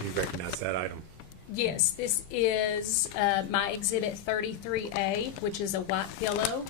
Do you recognize that item? Yes, this is my Exhibit 33A, which is a white pillow.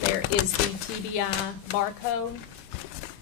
There is the TBI barcode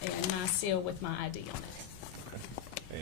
and my seal with my ID on it. Okay.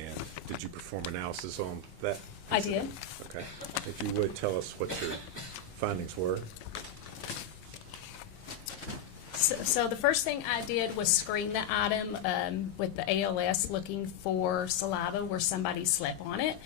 And did you perform analysis on that? I did. Okay. If you would, tell us what your findings were. So the first thing I did was screen the item with the ALS looking for saliva where somebody slept on it.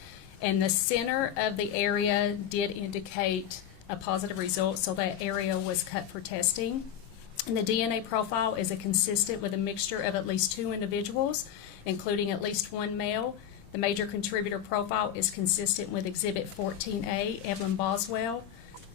And the center of the area did indicate a positive result, so that area was cut for testing. And the DNA profile is consistent with a mixture of at least 2 individuals, including at least 1 male. The major contributor profile is consistent with Exhibit 14A, Evelyn Boswell,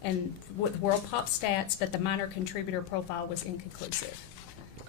and with World Pop Stats, but the minor contributor profile was inconclusive.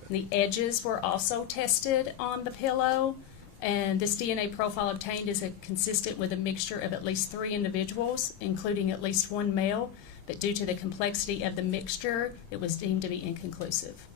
The edges were also tested on the pillow, and this DNA profile obtained is consistent with a mixture of at least 3 individuals, including at least 1 male, but due to the complexity of the mixture, it was deemed to be inconclusive.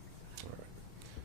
All right.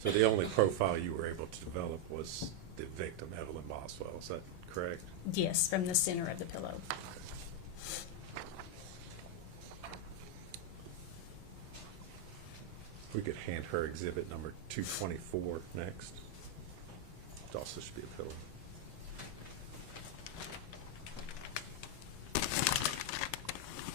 So the only profile you were able to develop was the victim, Evelyn Boswell. Is that correct? Yes, from the center of the pillow. We could hand her exhibit number 224 next. It also should be a pillow.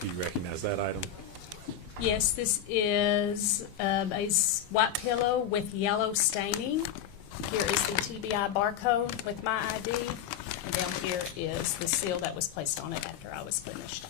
Do you recognize that item? Yes, this is a white pillow with yellow staining. Here is the TBI barcode with my ID, and down here is the seal that was placed on it after I was finished.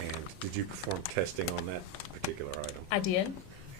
And did you perform testing on that particular item? I did.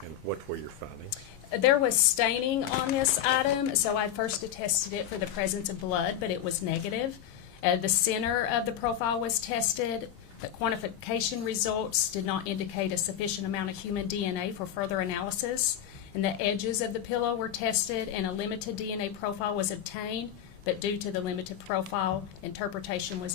And what were your findings? There was staining on this item, so I first tested it for the presence of blood, but it was negative. The center of the profile was tested, but quantification results did not indicate a sufficient amount of human DNA for further analysis. And the edges of the pillow were tested, and a limited DNA profile was obtained, but due to the limited profile, interpretation was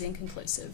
inconclusive.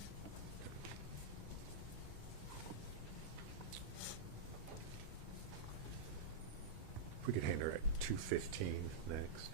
If we could hand her at 2:15 next.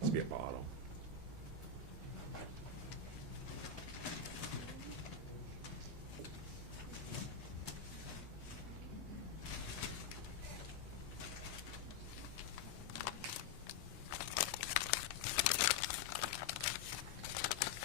This be a bottle.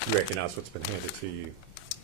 You recognize what's been handed to you?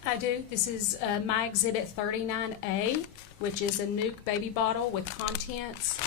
I do. This is my Exhibit 39A, which is a Nuke baby bottle with contents.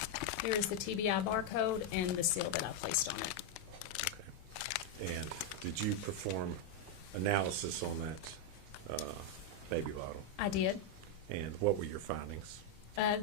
Here is the TBI barcode and the seal that I placed on it. Okay. And did you perform analysis on that baby bottle? I did. And what were your findings?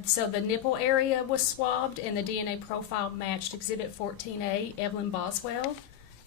So the nipple area was swabbed, and the DNA profile matched Exhibit 14A, Evelyn Boswell.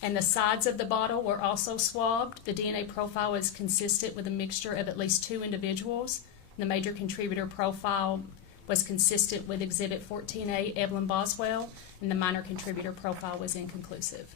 And the sides of the bottle were also swabbed. The DNA profile was consistent with a mixture of at least 2 individuals. The major contributor profile was consistent with Exhibit 14A, Evelyn Boswell, and the minor contributor profile was inconclusive.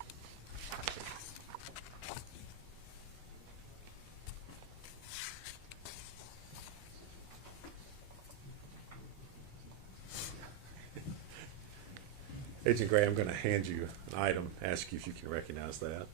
Agent Gray, I'm going to hand you an item, ask you if you can recognize that.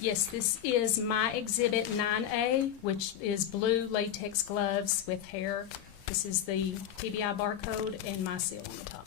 Yes, this is my Exhibit 9A, which is blue latex gloves with hair. This is the TBI barcode and my seal on the top.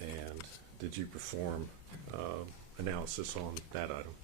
Okay. And did you perform analysis on that item?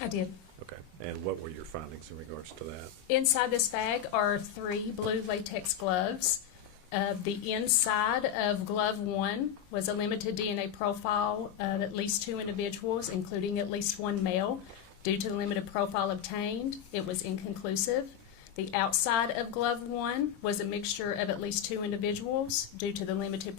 I did. Okay. And what were your findings in regards to that? Inside this bag are 3 blue latex gloves. The inside of glove 1 was a limited DNA profile of at least 2 individuals, including at least 1 male. Due to the limited profile obtained, it was inconclusive. The outside of glove 1 was a mixture of at least 2 individuals. Due to the limited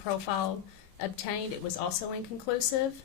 profile obtained, it was also inconclusive.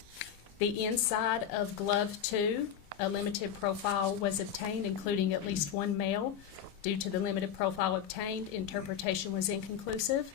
The inside of glove 2, a limited profile was obtained, including at least 1 male. Due to the limited profile obtained, interpretation was inconclusive.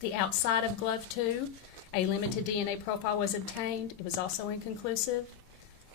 The outside of glove 2, a limited DNA profile was obtained. It was also inconclusive.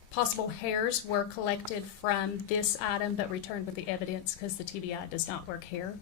Possible hairs were collected from this item but returned with the evidence because the TBI does not work hair.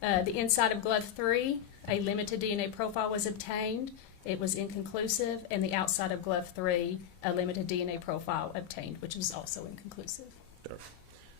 The inside of glove 3, a limited DNA profile was obtained. It was inconclusive. And the outside of glove 3, a limited DNA profile obtained, which was also inconclusive. Sure.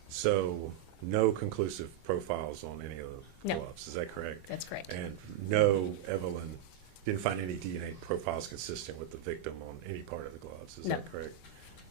So no conclusive profiles on any of the No. gloves, is that correct? That's correct. And no, Evelyn didn't find any DNA profiles consistent with the victim on any part of the gloves, is No. that correct?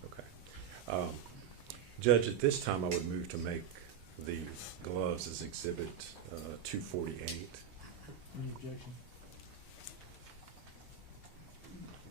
Okay. Judge, at this time I would move to make the gloves as Exhibit 248. Any objection?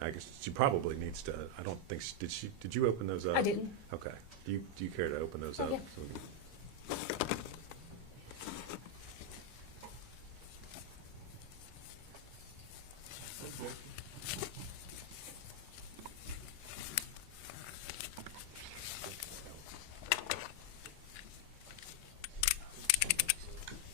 I guess she probably needs to, I don't think, did you open those up? I didn't. Okay. Do you care to open those Oh, up? yeah.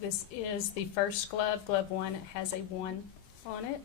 This is the first glove, glove 1. It has a 1 on it.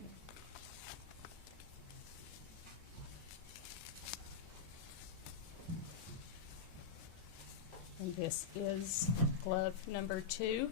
And this is glove number 2.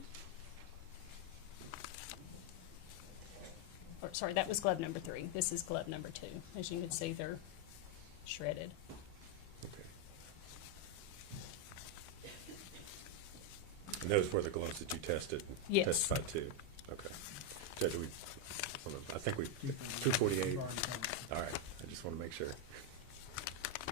Or, sorry, that was glove number 3. This is glove number 2. As you can see, they're shredded. Okay. And those were the gloves that you tested and Yes. testified to? Okay. Judge, I think we, 248. You've already done it. All right, I just want to make sure.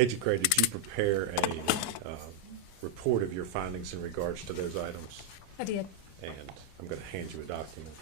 Agent Gray, did you prepare a report of your findings in regards to those items? I did. And I'm going to hand you a document.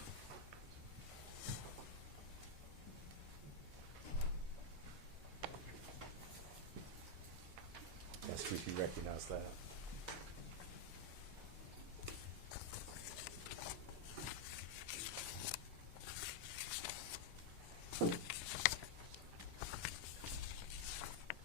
Ask if you recognize that.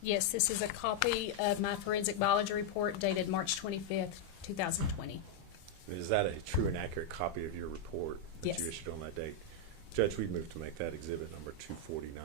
Yes, this is a copy of my forensic biology report dated March 25th, 2020. Is that a true and accurate copy of your report that Yes. you issued on that date? Judge, we move to make that exhibit number 249.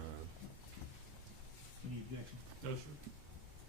Any objection? No, sir.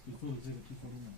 To full exhibit 249.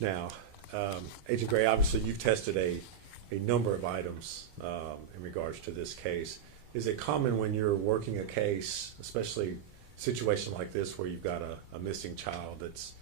Now, Agent Gray, obviously you've tested a number of items in regards to this case. Is it common when you're working a case, especially a situation like this where you've got a missing child that's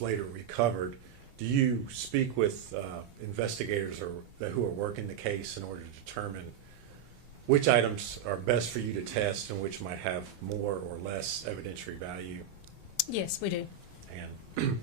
later recovered, do you speak with investigators who are working the case in order to determine which items are best for you to test and which might have more or less evidentiary value? Yes, we do. And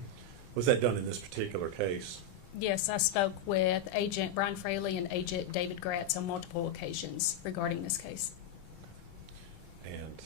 was that done in this particular case? Yes, I spoke with Agent Brian Fraley and Agent David Gratz on multiple occasions regarding this case. And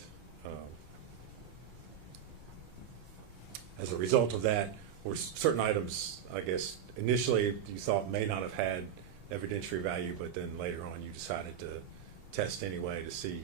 as a result of that, were certain items, I guess, initially you thought may not have had evidentiary value, but then later on you decided to test anyway to see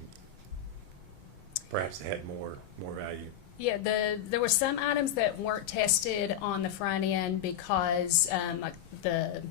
perhaps they had more value? Yeah, there were some items that weren't tested on the front end because, like the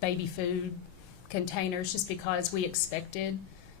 baby food containers, just because we expected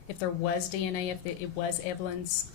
if there was DNA, if it was Evelyn's,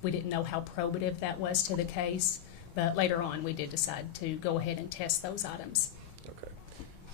we didn't know how probative that was to the case. But later on, we did decide to go ahead and test those items. Okay.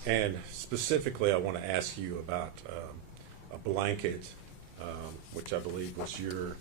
And specifically, I want to ask you about a blanket, which I believe was your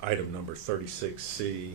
item number 36C.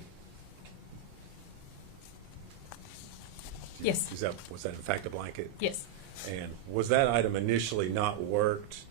Yes. Was that in fact a blanket? Yes. And was that item initially not worked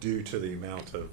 due to the amount of,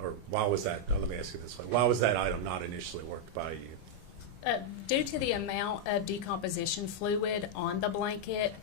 or why was that, let me ask you this way, why was that item not initially worked by you? Due to the amount of decomposition fluid on the blanket,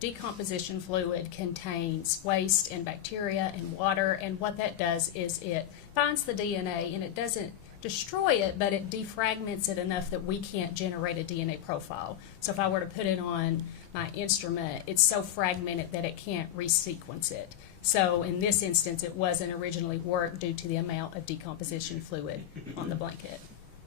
decomposition fluid contains waste and bacteria and water, and what that does is it finds the DNA and it doesn't destroy it, but it defragments it enough that we can't generate a DNA profile. So if I were to put it on my instrument, it's so fragmented that it can't resequence it. So in this instance, it wasn't originally worked due to the amount of decomposition fluid on the blanket.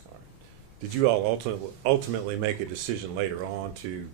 All right. Did you all ultimately make a decision later on to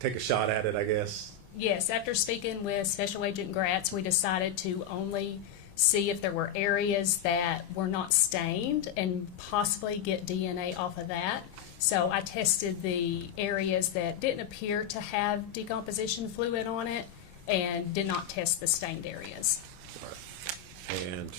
take a shot at it, I guess? Yes, after speaking with Special Agent Gratz, we decided to only see if there were areas that were not stained and possibly get DNA off of that. So I tested the areas that didn't appear to have decomposition fluid on it and did not test the stained areas. Right. And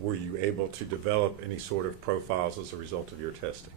were you able to develop any sort of profiles as a result of your testing?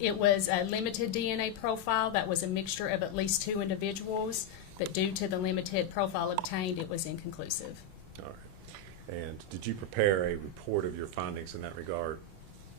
It was a limited DNA profile that was a mixture of at least 2 individuals, but due to the limited profile obtained, it was inconclusive. All right. And did you prepare a report of your findings in that regard?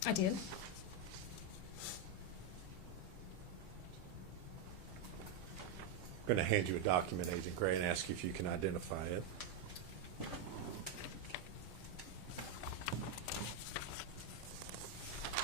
I did. I'm going to hand you a document, Agent Gray, and ask you if you can identify it.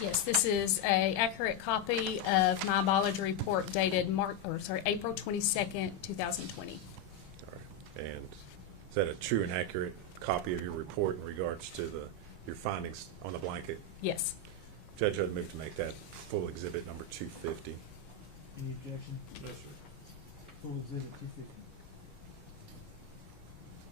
Yes, this is an accurate copy of my biology report dated April 22nd, 2020. All right. And is that a true and accurate copy of your report in regards to your findings on the blanket? Yes. Judge, I'd move to make that full exhibit number 250. Any objection? No, sir. Full exhibit 250.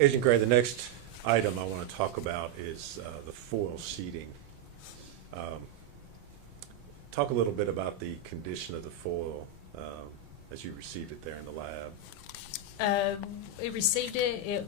Agent Gray, the next item I want to talk about is the foil sheeting. Talk a little bit about the condition of the foil as you received it there in the lab. We received it.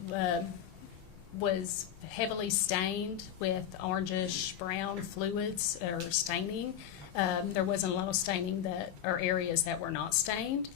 was heavily stained with orangish brown fluids or staining. There wasn't a lot of staining or areas that were not stained.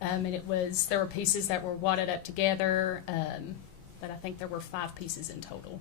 And there were pieces that were wadded up together, but I think there were 5 pieces in total.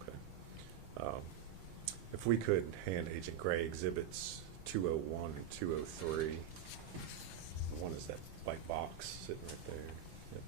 Okay. If we could hand Agent Gray exhibits 201 and 203. One is that white box sitting right there. Yep.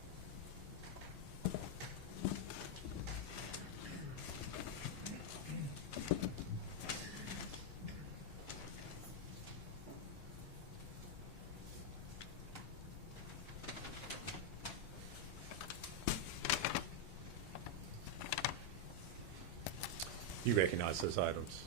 You recognize those items?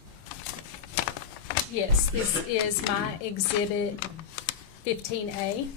Yes, this is my exhibit 15A.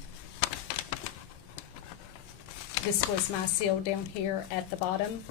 This was my seal down here at the bottom.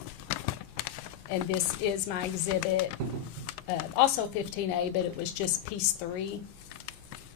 And this is my exhibit, also 15A, but it was just piece 3.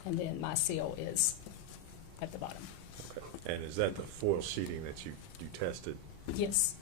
And then my seal is at the bottom. Okay. And is that the foil sheeting that you tested? Yes.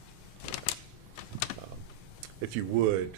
If you would,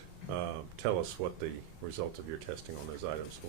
tell us what the result of your testing on those items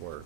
were.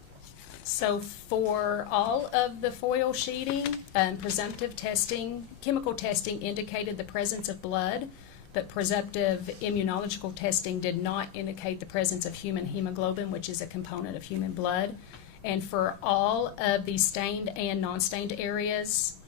So for all of the foil sheeting, presumptive testing, chemical testing indicated the presence of blood, but presumptive immunological testing did not indicate the presence of human hemoglobin, which is a component of human blood. And for all of the stained and non-stained areas,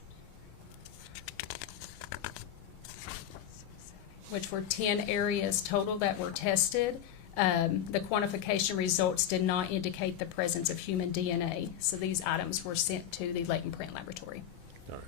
which were 10 areas total that were tested, the quantification results did not indicate the presence of human DNA. So these items were sent to the latent print laboratory. All right.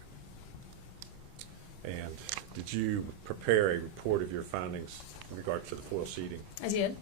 And did you prepare a report of your findings in regard to the foil sheeting? I did.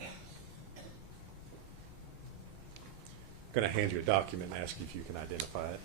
I'm going to hand you a document and ask you if you can identify it.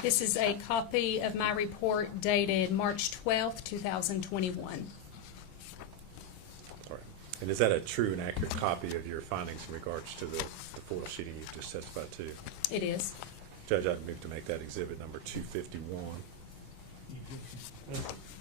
This is a copy of my report dated March 12th, 2021. All right. And is that a true and accurate copy of your findings in regards to the foil sheeting you've just testified to? It is. Judge, I'd move to make that exhibit number 251.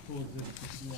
Full exhibit 51.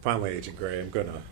Finally, Agent Gray, I'm going to,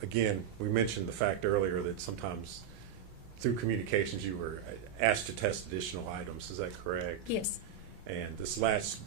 again, we mentioned the fact earlier that sometimes through communications you were asked to test additional items. Is that correct? Yes. And this last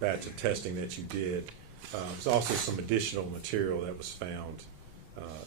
batch of testing that you did, there's also some additional material that was found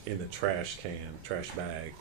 in the trash bag,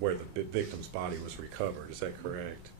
where the victim's body was recovered. Is that correct?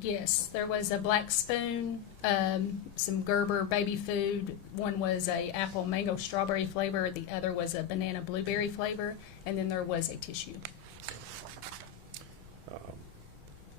Yes, there was a black spoon, some Gerber baby food. One was a apple mango strawberry flavor, the other was a banana blueberry flavor, and then there was a tissue.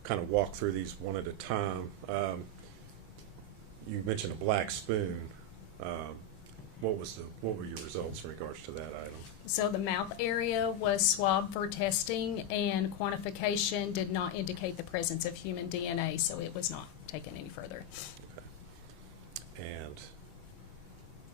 Kind of walk through these one at a time. You mentioned a black spoon. What were your results in regards to that item? So the mouth area was swabbed for testing, and quantification did not indicate the presence of human DNA, so it was not taken any further. Okay. And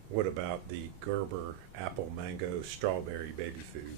what about the Gerber apple mango strawberry baby food?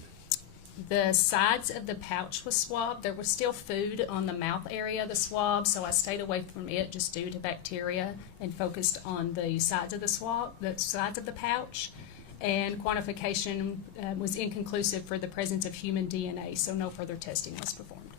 The sides of the pouch was swabbed. There was still food on the mouth area of the swab, so I stayed away from it just due to bacteria and focused on the sides of the swab, the sides of the pouch. And quantification was inconclusive for the presence of human DNA, so no further testing was performed.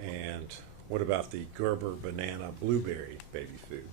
And what about the Gerber banana blueberry baby food?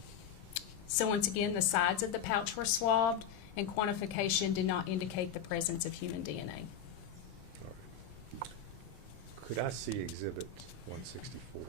So once again, the sides of the pouch were swabbed, and quantification did not indicate the presence of human DNA. All right. Could I see Exhibit 164?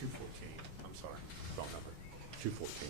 214. I'm sorry, wrong number. 214.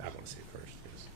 I want to see it first, yes.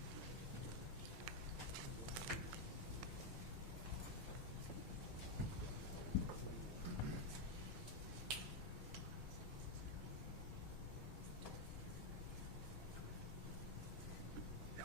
Yeah,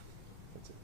that's it.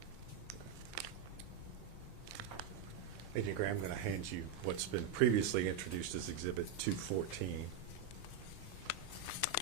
Okay. Agent Gray, I'm going to hand you what's been previously introduced as Exhibit 214.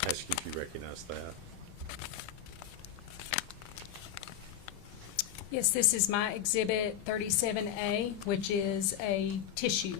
Ask you if you recognize that. Yes, this is my exhibit 37A, which is a tissue.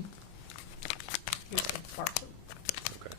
Here's a barcode. Okay.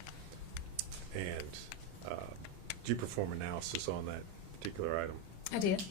And did you perform analysis on that particular item? I did.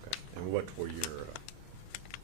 Okay. And what were your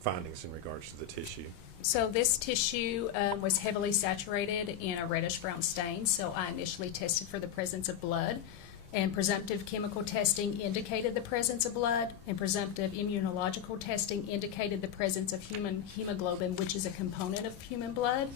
findings in regards to the tissue? So this tissue was heavily saturated in a reddish-brown stain, so I initially tested for the presence of blood. And presumptive chemical testing indicated the presence of blood, and presumptive immunological testing indicated the presence of human hemoglobin, which is a component of human blood.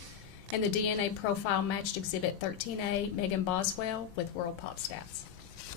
And the DNA profile matched Exhibit 13A, Megan Boswell, with World Pop Stats.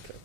Okay.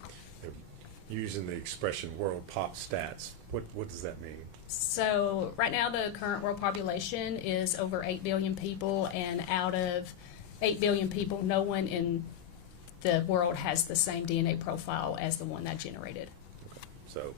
Using the expression World Pop Stats, what does that mean? So right now the current world population is over 8 billion people, and out of 8 billion people, no one in the world has the same DNA profile as the one that generated. Okay. So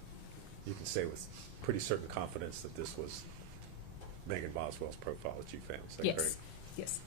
you can say with pretty certain confidence that this was Megan Boswell's profile that you found. Is that Yes. correct? Yes.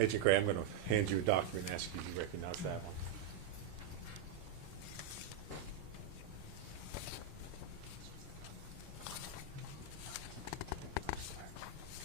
Agent Gray, I'm going to hand you a document and ask you if you recognize that one.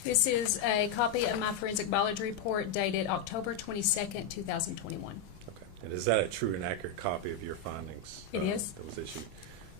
This is a copy of my forensic biology report dated October 22nd, 2021. Okay. And is that a true and accurate copy of your findings? It is. That was issued.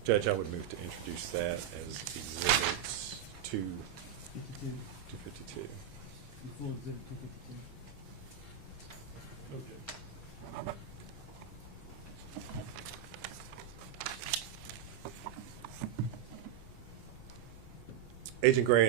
Judge, I would move to introduce that as Exhibits 252. Full exhibit 252. Agent Gray,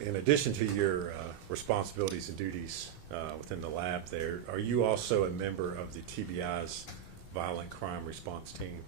in addition to your responsibilities and duties within the lab there, are you also a member of the TBI's violent crime response team?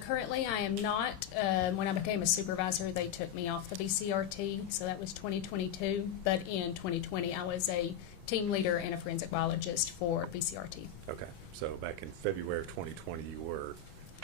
Currently, I am not. When I became a supervisor, they took me off the VCRT, so that was 2022. But in 2020, I was a team leader and a forensic biologist for VCRT. Okay, so back in February of 2020, you were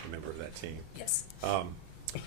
a member of that team. Yes.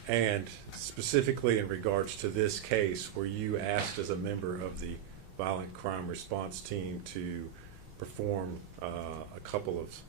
And specifically in regards to this case, were you asked as a member of the violent crime response team to perform a couple of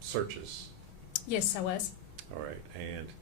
searches? Yes, I was. All right, and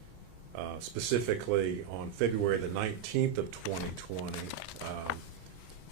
specifically on February the 19th of 2020,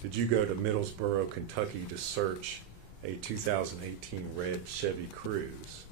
did you go to Middlesboro, Kentucky to search a 2018 red Chevy Cruze?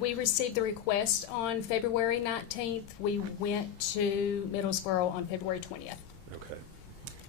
We received the request on February 19th. We went to Middlesboro on February 20th. Okay,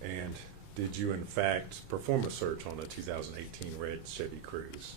and did you in fact perform a search on a 2018 red Chevy Cruze?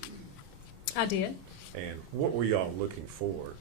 I did. And what were y'all looking for?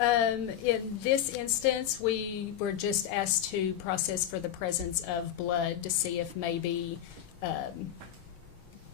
In this instance, we were just asked to process for the presence of blood to see if maybe,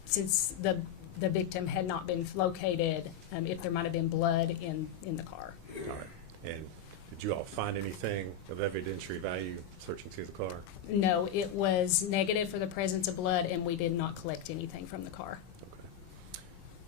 since the victim had not been located, if there might have been blood in the car. All right, and did you all find anything of evidentiary value searching through the car? No, it was negative for the presence of blood, and we did not collect anything from the car. Okay.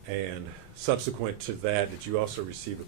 And subsequent to that, did you also receive a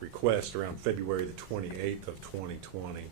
request around February the 28th of 2020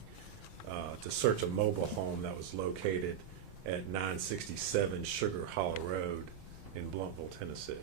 to search a mobile home that was located at 967 Sugar Hollow Road in Blumpville, Tennessee?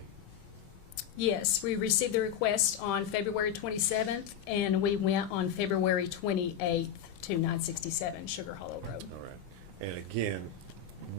Yes, we received the request on February 27th, and we went on February 28th to 967 Sugar Hollow Road. All right. And again,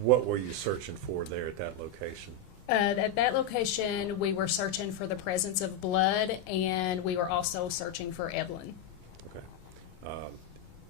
what were you searching for there at that location? At that location, we were searching for the presence of blood, and we were also searching for Evelyn. Okay.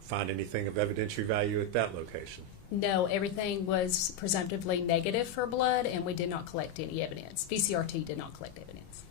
Find anything of evidentiary value at that location? No, everything was presumptively negative for blood, and we did not collect any evidence. VCRT did not collect evidence.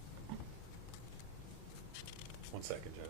1 second, Judge.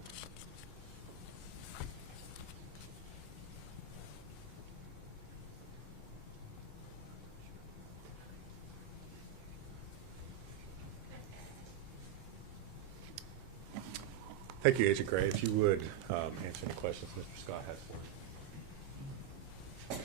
Thank you, Agent Gray. If you would answer any questions Mr. Scott has for you.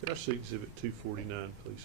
Could I see Exhibit 249, please?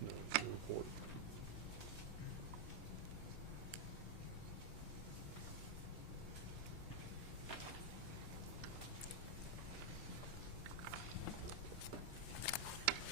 No, it's the report.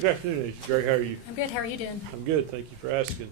Good afternoon, Agent Gray. How are you? I'm good. How are you doing? I'm good. Thank you for asking.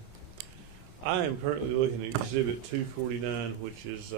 I am currently looking at Exhibit 249, which is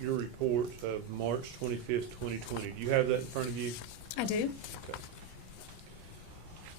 your report of March 25th, 2020. Do you have that in front of you? I do. Okay.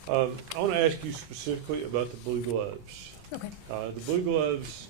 I want to ask you specifically about the blue gloves. Okay. The blue gloves,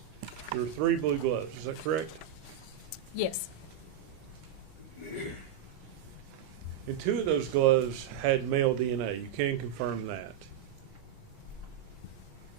there are 3 blue gloves. Is that correct? Yes. And 2 of those gloves had male DNA. You can confirm that.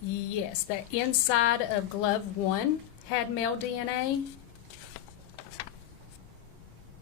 Yes. The inside of glove 1 had male DNA.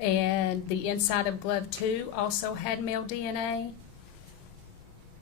And the inside of glove 2 also had male DNA.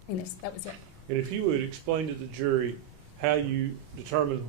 And that was it. And if you would explain to the jury how you determine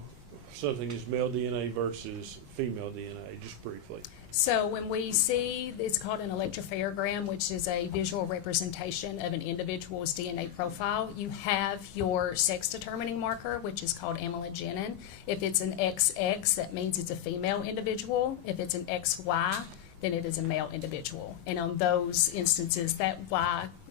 something is male DNA versus female DNA, just briefly. So when we see, it's called an electropherogram, which is a visual representation of an individual's DNA profile. You have your sex determining marker, which is called amylogenin. If it's an XX, that means it's a female individual. If it's an XY, then it is a male individual. And on those instances, that Y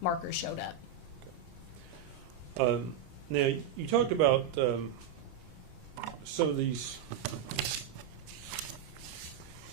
marker showed up. Now, you talked about some of these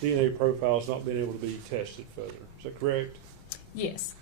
DNA profiles not being able to be tested further. Is that correct? Yes.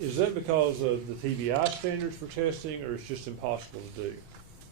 Is that because of the TBI standards for testing, or it's just impossible to do?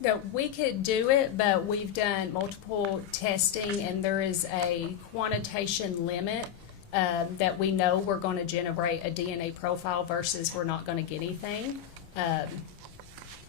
No, we could do it, but we've done multiple testing, and there is a quantitation limit that we know we're going to generate a DNA profile versus we're not going to get anything.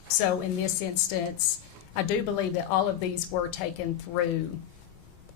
So in this instance, I do believe that all of these were taken through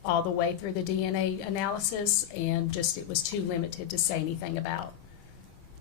all the way through the DNA analysis, and just it was too limited to say anything about.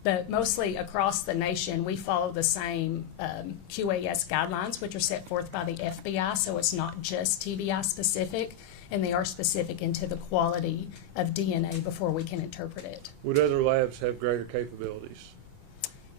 But mostly across the nation, we follow the same QAS guidelines, which are set forth by the FBI, so it's not just TBI specific, and they are specific into the quality of DNA before we can interpret it. Would other labs have greater capabilities?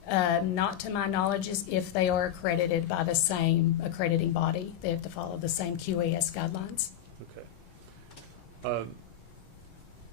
Not to my knowledge, is if they are accredited by the same accrediting body. They have to follow the same QAS guidelines. Okay.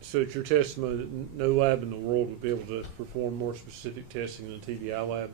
So it's your testimony that no lab in the world would be able to perform more specific testing than the TBI lab?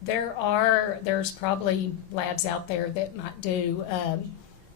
There's probably labs out there that might do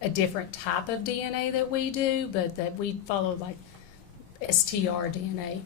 a different type of DNA that we do, but that we follow like STR DNA.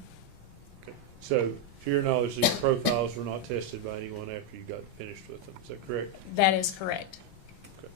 Okay. So to your knowledge, these profiles were not tested by anyone after you got finished with them. Is that correct? That is correct. Okay.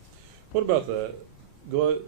What about the glove,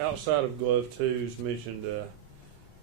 outside of glove 2's mentioned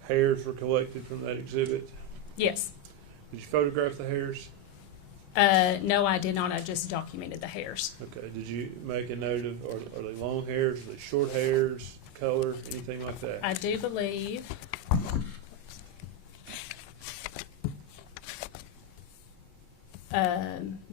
hairs were collected from that exhibit? Yes. Did you photograph the hairs? No, I did not. I just documented the hairs. Okay. Did you make a note of, are they long hairs, are they short hairs, color, anything like that? I do believe.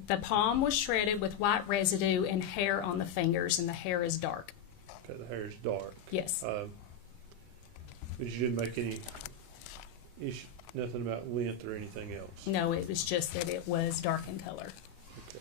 The palm was shredded with white residue and hair on the fingers, and the hair is dark. Okay, the hair is dark. Yes. But you didn't make any issue, nothing about length or anything else? No, it was just that it was dark in color. Okay.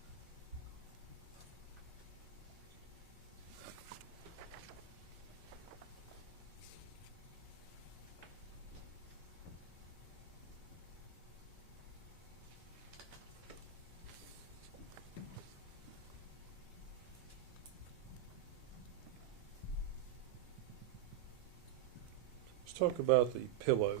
Let's talk about the pillow.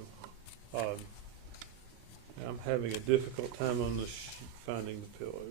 I'm having a difficult time on this finding the pillow.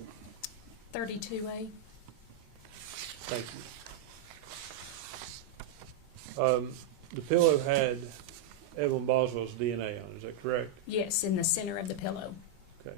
32A. Thank you. The pillow had Evelyn Boswell's DNA on it, is that correct? Yes, in the center of the pillow. Okay.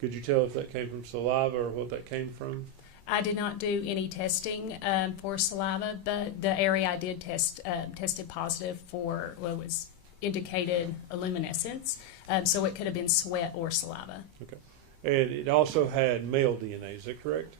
Could you tell if that came from saliva or what that came from? I did not do any testing for saliva, but the area I did test tested positive for what was indicated a luminescence, so it could have been sweat or saliva. Okay. And it also had male DNA, is that correct?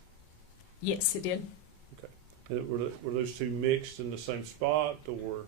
Yes, it did. Okay. And were those two mixed in the same spot, or?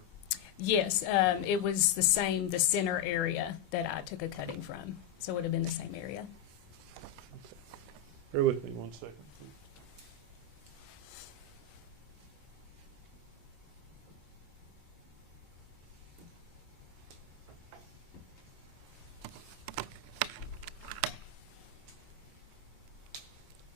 Yes, it was the center area that I took a cutting from, so it would have been the same area. Okay. Bear with me 1 second.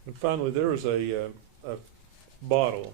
And finally, there was a bottle,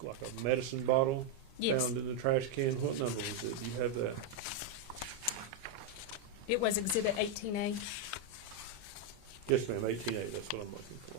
like a medicine bottle, Yes, found in the trash can. What number was it? Do you have that? it was Exhibit 18A. Yes, ma'am, 18A, that's what I'm looking for.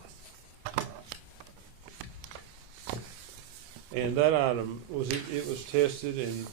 And that item, it was tested, and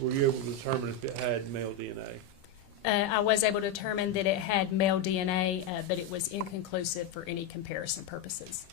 were you able to determine if it had male DNA? I was able to determine that it had male DNA, but it was inconclusive for any comparison purposes.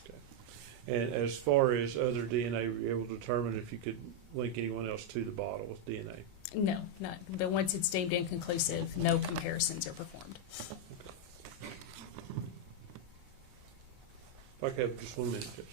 And as far as other DNA, were you able to determine if you could link anyone else to the bottle with DNA? No, not. But once it's deemed inconclusive, no comparisons are performed. If I could have just 1 minute, Judge.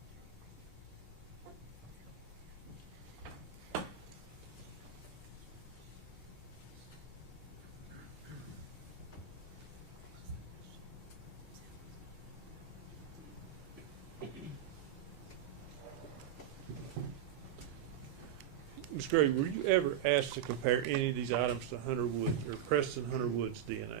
Ms. Gray, were you ever asked to compare any of these items to Hunter Woods or Preston Hunter Woods DNA?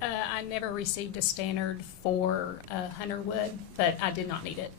I never received a standard for Hunter Wood, but I did not need it.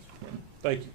Thank you.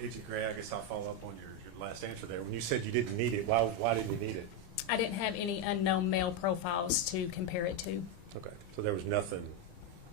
Agent Gray, I guess I'll follow up on your last answer there. When you said you didn't need it, why didn't you need it? I didn't have any unknown male profiles to compare it to. Okay, so there was nothing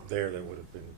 there that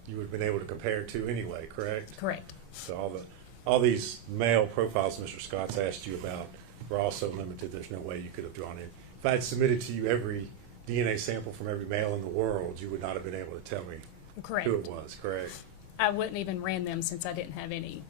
you would have been able to compare it to anyway, correct? Correct. So all these male profiles Mr. Scott's asked you about were also limited. There's no way you could have drawn it. If I had submitted to you every DNA sample from every male in the world, you would not have been able to tell me Correct. who it was, correct? I wouldn't even ran them since I didn't have any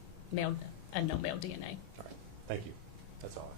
unknown male DNA. All right, thank you. That's all I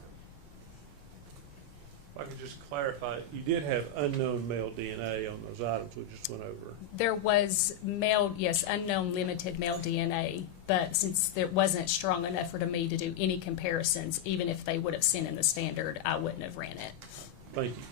If I could just clarify, you did have unknown male DNA on those items we just went over. There was unknown limited male DNA, but since there wasn't strong enough for me to do any comparisons, even if they would have sent in the standard, I wouldn't have ran it. Thank you.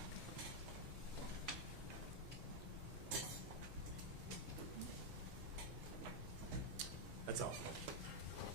That's all.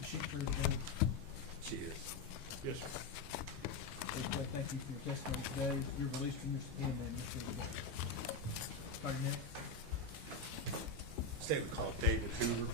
Is she clear to go? She is. Yes, sir. Thank you for your testimony today. You're released from your subpoena, and you're free to go. Start your name. Statement called David Hoover.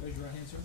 Raise your right hand, sir.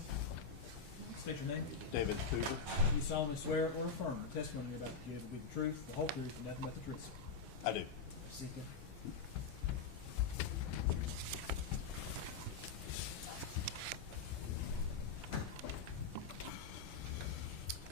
State your name. David Hoover. Do you solemnly swear or affirm the testimony you're about to give will be the truth, the whole truth, and nothing but the truth? I do. Seeker.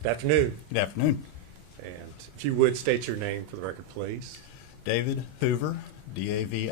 Good afternoon. Good afternoon. And if you would state your name for the record, please. David Hoover, David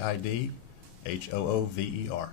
Hoover.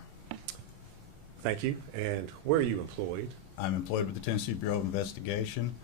Thank you. And where are you employed? I'm employed with the Tennessee Bureau of Investigation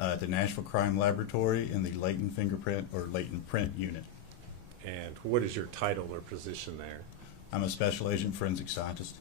at the Nashville Crime Laboratory in the latent fingerprint or latent print unit. And what is your title or position there? I'm a special agent forensic scientist.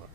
All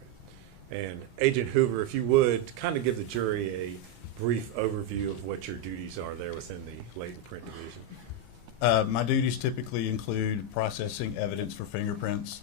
right. And Agent Hoover, if you would kind of give the jury a brief overview of what your duties are there within the latent print division. My duties typically include processing evidence for fingerprints,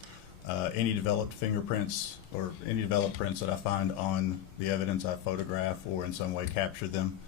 any developed fingerprints or any developed prints that I find on the evidence I photograph or in some way capture them,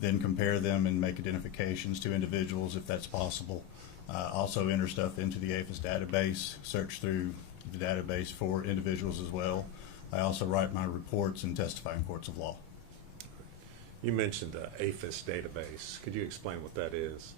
then compare them and make identifications to individuals if that's possible. Also enter stuff into the APHIS database, search through the database for individuals as well. I also write my reports and testify in courts of law. You mentioned the APHIS database. Could you explain what that is?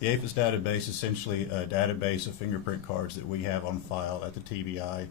The APHIS database is essentially a database of fingerprint cards that we have on file at the TBI,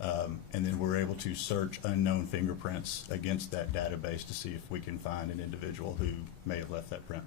and then we're able to search unknown fingerprints against that database to see if we can find an individual who may have left that print.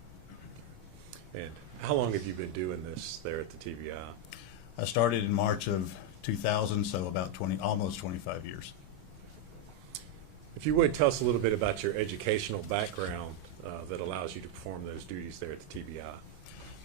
And how long have you been doing this there at the TBI? I started in March of 2000, so about almost 25 years. If you would, tell us a little bit about your educational background that allows you to perform those duties there at the TBI.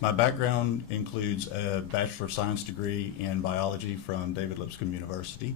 My background includes a Bachelor of Science degree in biology from David Lipscomb University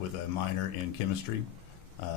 with a minor in chemistry.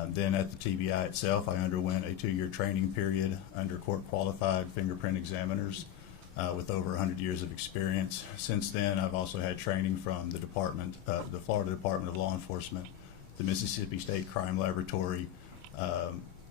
Then at the TBI itself, I underwent a 2-year training period under court-qualified fingerprint examiners with over 100 years of experience. Since then, I've also had training from the Florida Department of Law Enforcement, the Mississippi State Crime Laboratory,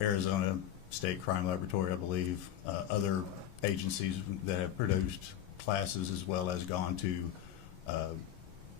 Arizona State Crime Laboratory, I believe, other agencies that have produced classes, as well as gone to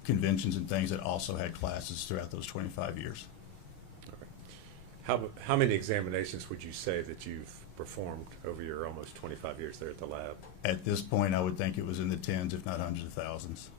conventions and things that also had classes throughout those 25 years. All right. How many examinations would you say that you've performed over your almost 25 years there at the lab? At this point, I would think it was in the tens, if not hundreds of thousands.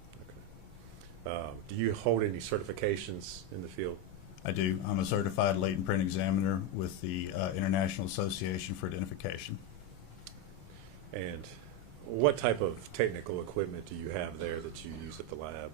Okay. Do you hold any certifications in the field? I do. I'm a certified latent print examiner with the International Association for Identification. And what type of technical equipment do you have there that you use at the lab?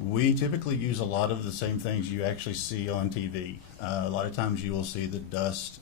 We typically use a lot of the same things you actually see on TV. A lot of times you will see the dust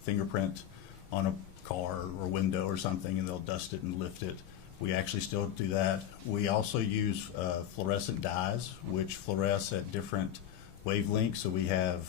fingerprint on a car or window or something, and they'll dust it and lift it. We actually still do that. We also use fluorescent dyes, which fluoresce at different wavelengths. So we have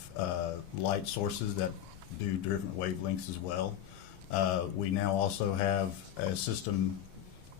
light sources that do different wavelengths as well. We now also have a system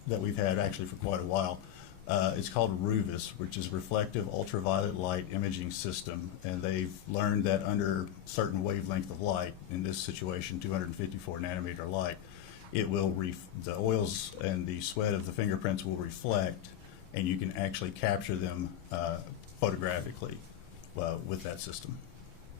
that we've had actually for quite a while. It's called RUVIS, which is Reflective Ultraviolet Light Imaging System, and they've learned that under certain wavelength of light, in this situation 254 nanometer light, it will the oils and the sweat of the fingerprints will reflect, and you can actually capture them photographically with that system.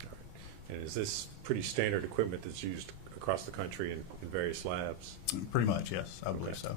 All right. And is this pretty standard equipment that's used across the country in various labs? Pretty much, yes. I believe so.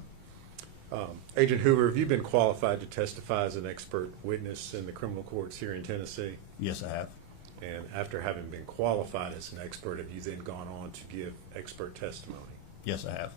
Agent Hoover, have you been qualified to testify as an expert witness in the criminal courts here in Tennessee? Yes, I have. And after having been qualified as an expert, have you then gone on to give expert testimony? Yes, I have.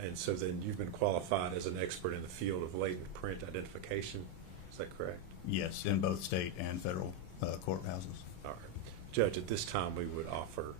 And so then you've been qualified as an expert in the field of latent print identification, is that correct? Yes, in both state and federal courthouses. All right. Judge, at this time we would offer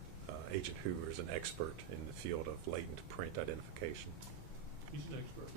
Agent Hoover as an expert in the field of latent print identification. He's an expert.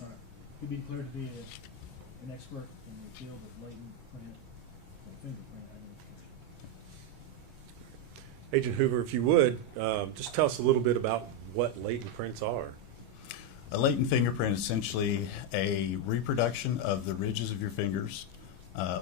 All right. He'd be declared to be an expert in the field of latent print or fingerprint identification. Agent Hoover, if you would, just tell us a little bit about what latent prints are. A latent fingerprint is essentially a reproduction of the ridges of your fingers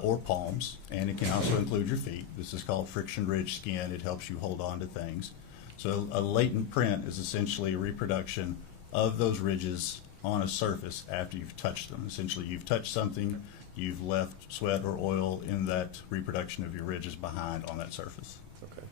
or palms, and it can also include your feet. This is called friction ridge skin. It helps you hold on to things. So a latent print is essentially a reproduction of those ridges on a surface after you've touched them. Essentially, you've touched something, you've left sweat or oil in that reproduction of your ridges behind on that surface. Okay.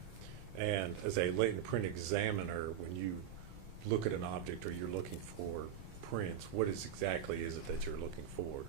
And as a latent print examiner, when you look at an object or you're looking for prints, what exactly is it that you're looking for?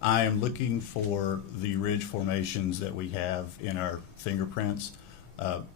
I am looking for the ridge formations that we have in our fingerprints.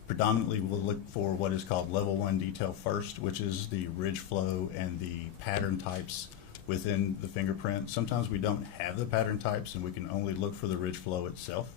Predominantly, we'll look for what is called level 1 detail first, which is the ridge flow and the pattern types within the fingerprint. Sometimes we don't have the pattern types and we can only look for the ridge flow itself.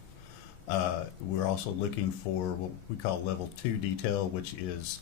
We're also looking for what we call level 2 detail, which is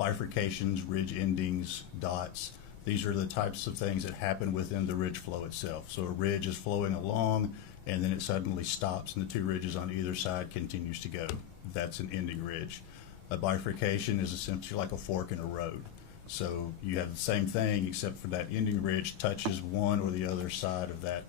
bifurcations, ridge endings, dots. These are the types of things that happen within the ridge flow itself. So a ridge is flowing along and then it suddenly stops and the two ridges on either side continues to go. That's an ending ridge. A bifurcation is essentially like a fork in a road. So you have the same thing except for that ending ridge touches one or the other side of that,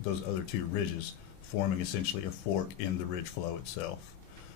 those other two ridges, forming essentially a fork in the ridge flow itself.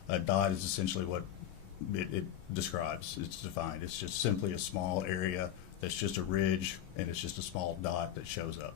A dot is essentially what it describes. It's defined. It's just simply a small area that's just a ridge and it's just a small dot that shows up.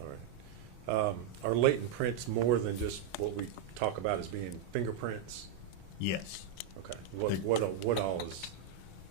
All right. Are latent prints more than just what we talk about as being fingerprints? Yes. Okay. What all is?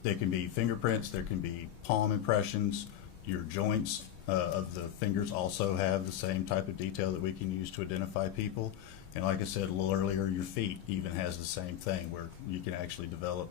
There can be fingerprints, there can be palm impressions, your joints of the fingers also have the same type of detail that we can use to identify people. And like I said a little earlier, your feet even has the same thing where you can actually develop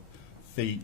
feet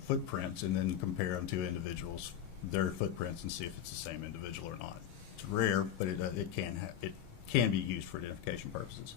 footprints and then compare them to individuals, their footprints, and see if it's the same individual or not. It's rare, but it can be used for identification purposes.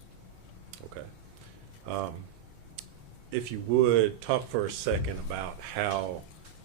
Okay. If you would, talk for a second about how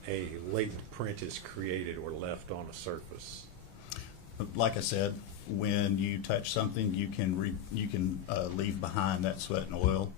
a latent print is created or left on a surface. Like I said, when you touch something, you can leave behind that sweat and oil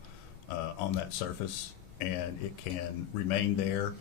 on that surface, and it can remain there,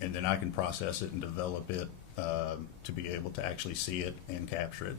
and then I can process it and develop it to be able to actually see it and capture it.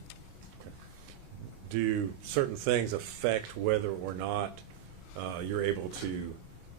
Okay. Do certain things affect whether or not you're able to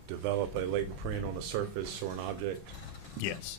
develop a latent print on a surface or an object? Yes.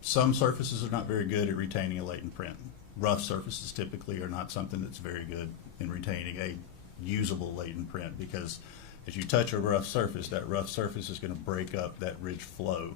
Some surfaces are not very good at retaining a latent print. Rough surfaces typically are not something that's very good in retaining a usable latent print, because as you touch a rough surface, that rough surface is going to break up that ridge flow.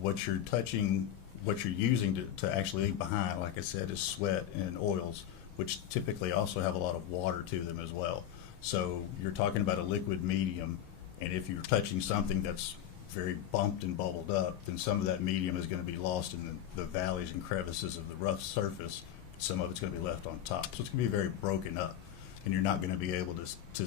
What you're touching, what you're using to actually leave behind, like I said, is sweat and oils, which typically also have a lot of water to them as well. So you're talking about a liquid medium, and if you're touching something that's very bumped and bubbled up, then some of that medium is going to be lost in the valleys and crevices of the rough surface. Some of it's going to be left on top. So it's going to be very broken up, and you're not going to be able to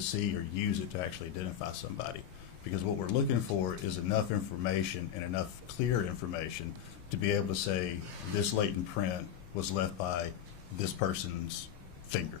see or use it to actually identify somebody. Because what we're looking for is enough information and enough clear information to be able to say this latent print was left by this person's finger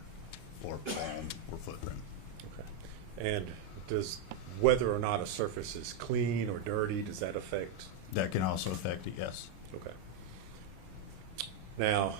or palm or footprint. Okay. And does whether or not a surface is clean or dirty, does that affect? That can also affect it, yes. Okay. Now,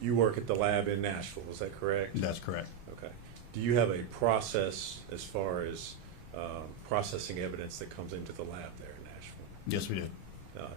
you work at the lab in Nashville, is that correct? That's correct. Okay. Do you have a process as far as processing evidence that comes into the lab there in Nashville? Yes, we do.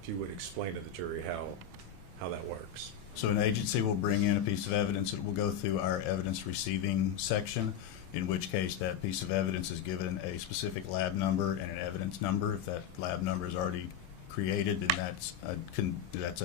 If you would explain to the jury how that works. So an agency will bring in a piece of evidence. It will go through our evidence receiving section, in which case that piece of evidence is given a specific lab number and an evidence number. If that lab number is already created, then that's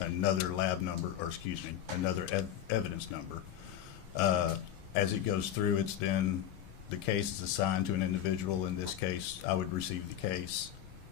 another lab number, or excuse me, another evidence number. As it goes through, it's then the case is assigned to an individual. In this case, I would receive the case.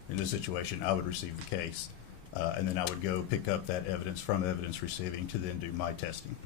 In this situation, I would receive the case. And then I would go pick up that evidence from evidence receiving to then do my testing.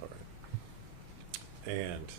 All right. And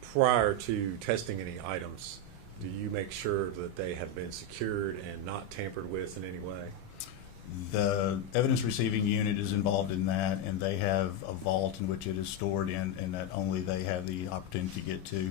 prior to testing any items, do you make sure that they have been secured and not tampered with in any way? The evidence receiving unit is involved in that, and they have a vault in which it is stored in, and that only they have the opportunity to get to.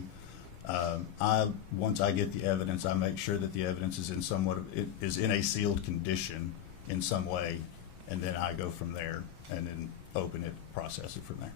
Once I get the evidence, I make sure that the evidence is in a sealed condition in some way, and then I go from there and then open it, process it from there.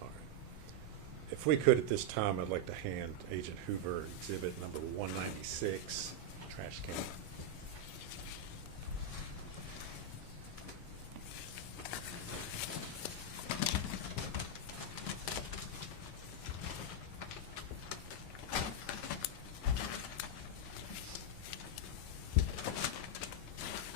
All right. If we could at this time, I'd like to hand Agent Hoover exhibit number 196, trash can.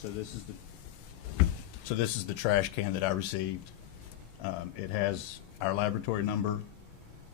So this is the trash can that I received. It has our laboratory number.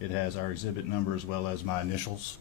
It has our exhibit number as well as my initials.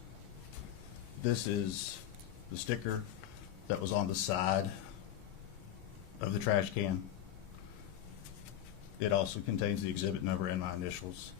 This is the sticker that was on the side of the trash can. It also contains the exhibit number and my initials.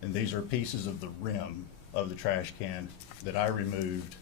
And these are pieces of the rim of the trash can that I removed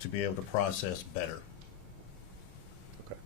to be able to process better. Okay.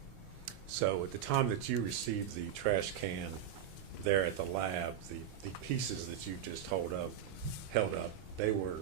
So at the time that you received the trash can there at the lab, the pieces that you just held up, they were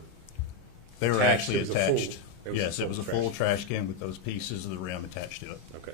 actually it was attached. Yes, It was a full trash can with those pieces of the rim attached to it. Okay.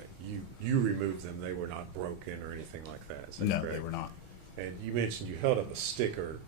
You removed them. They were not broken or anything like that. Is that No, correct? they were not. And you mentioned you held up a sticker.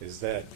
Is that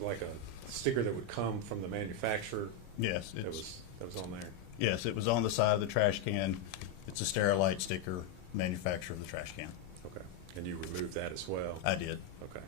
like a sticker that would come from the manufacturer? Yes, That was on there. yes, it was on the side of the trash can. It's a Sterilite sticker, manufacturer of the trash can. Okay. And you removed that as well? I did. Okay.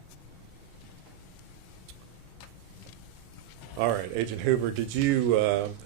All right, Agent Hoover, did you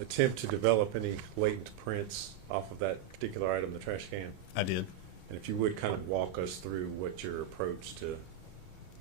attempt to develop any latent prints off of that particular item, the trash can? I did. And if you would kind of walk us through what your approach to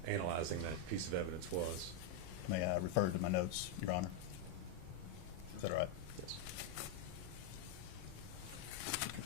analyzing that piece of evidence was. May I refer to my notes, Your Honor? Is that all right? Yes. Thank you.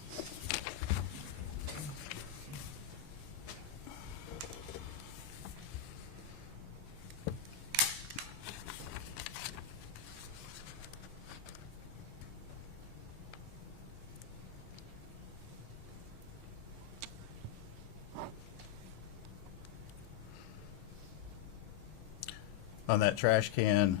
On that trash can,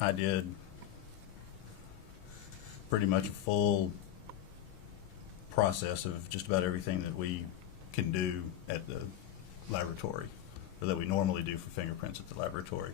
I did pretty much a full process of just about everything that we can do at the laboratory, or that we normally do for fingerprints at the laboratory,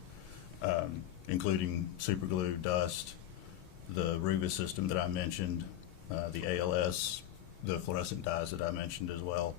including super glue, dust, the Ruba system that I mentioned, the ALS, the fluorescent dyes that I mentioned as well.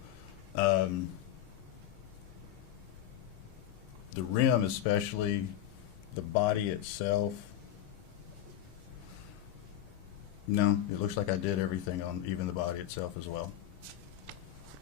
The rim, especially the body itself, no, it looks like I did everything on even the body itself as well.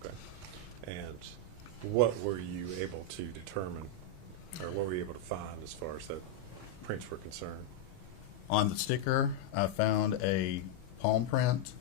Okay. And what were you able to determine, or what were you able to find as far as the prints were concerned? On the sticker, I found a palm print,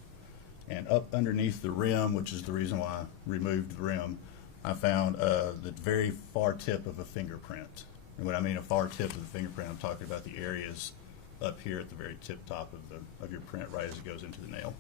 and up underneath the rim, which is the reason why I removed the rim, I found the very far tip of a fingerprint. And when I mean a far tip of the fingerprint, I'm talking about the areas up here at the very tip top of your print, right as it goes into the nail.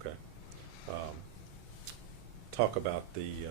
Okay. Talk about the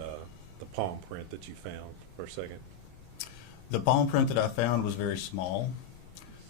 palm print that you found for a second. The palm print that I found was very small.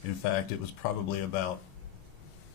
In fact, it was probably about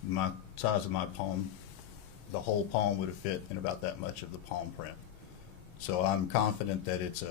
my size of my palm. The whole palm would have fit in about that much of the palm print. So I'm confident that it's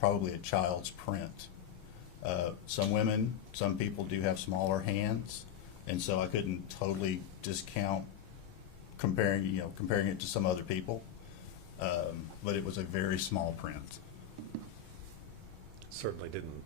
probably a child's print. Some women, some people do have smaller hands, and so I couldn't totally discount comparing it to some other people. But it was a very small print. Certainly didn't.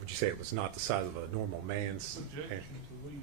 Would you say it was not the size of a normal man's hand? Objection to leave.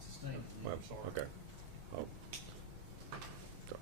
Sustained. Well, I'm sorry. okay. Oh. So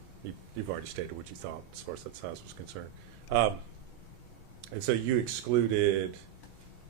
you've already stated what you thought as far as that size was concerned. And so you excluded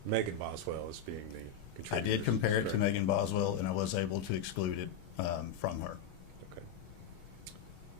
Megan Boswell as being the contributor. I did compare it to Megan Boswell, and I was able to exclude it from her. Okay.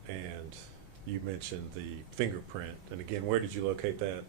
And you mentioned the fingerprint. And again, where did you locate that?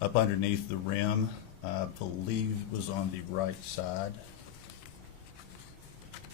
Up underneath the rim, I believe it was on the right side.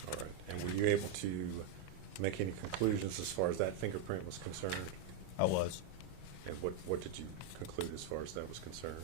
All right. And were you able to make any conclusions as far as that fingerprint was concerned? I was. And what did you conclude as far as that was concerned?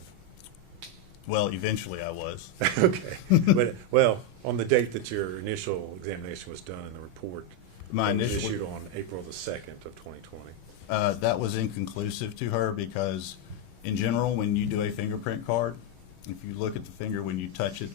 Well, eventually I was. Okay. But, well, on the date that your initial examination was done and the report was issued on April the 2nd of 2020. That was inconclusive to her because, in general, when you do a fingerprint card, if you look at the finger when you touch it,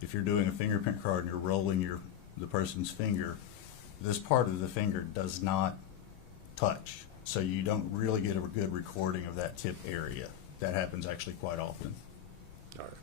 if you're doing a fingerprint card and you're rolling the person's finger, this part of the finger does not touch. So you don't really get a good recording of that tip area. That happens actually quite often. All right.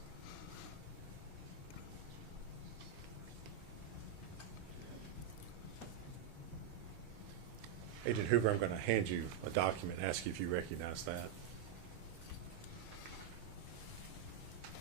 Agent Hoover, I'm going to hand you a document and ask you if you recognize that.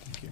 Thank you.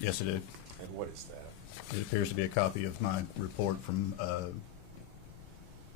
Yes, I do. And what is that? It appears to be a copy of my report from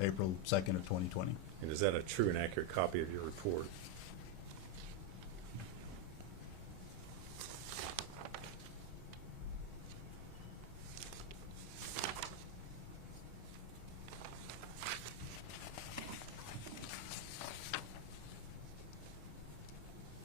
April 2nd of 2020. And is that a true and accurate copy of your report?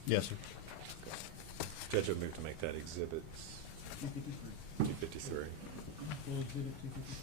Yes, sir. Judge, I move to make that exhibit 253. Full exhibit 253.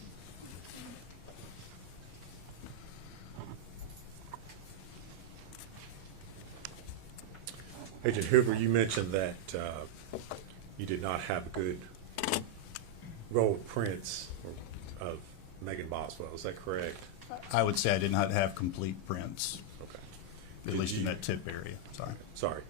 Agent Hoover, you mentioned that you did not have good rolled prints of Megan Boswell. Is that correct? I would say I did not have complete prints, Okay. at least in that tip area. Sorry. Sorry.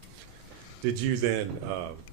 Did you then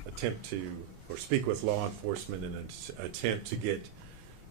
attempt to, or speak with law enforcement in an attempt to get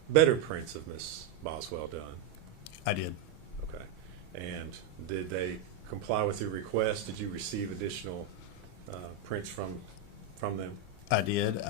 better prints of Miss Boswell done? I did. Okay. And did they comply with your request? Did you receive additional prints from them? I did.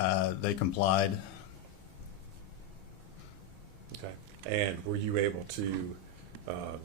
They complied. Okay. And were you able to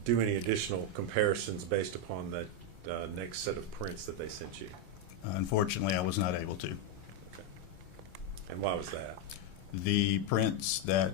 do any additional comparisons based upon that next set of prints that they sent you? Unfortunately, I was not able to. Okay. And why was that? The prints that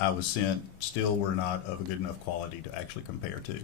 I was sent still were not of a good enough quality to actually compare to.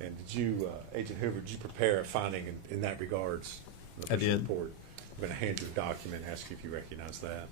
And did you, Agent Hoover, did you prepare a finding in that regards? In the I did. report? I'm going to hand you a document and ask you if you recognize that.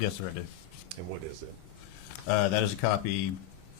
Yes, sir, I do. And what is it? That is a copy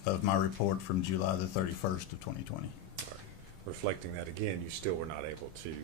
of my report from July the 31st of 2020. All right. Reflecting that again, you still were not able to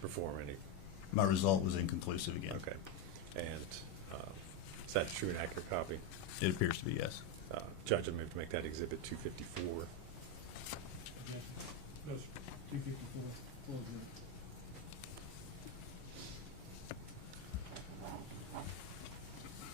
perform any. My result was inconclusive again. Okay. And is that a true and accurate copy? It appears to be, yes. Judge, I move to make that exhibit 254. Objection. No, sir. 254. Full exhibit.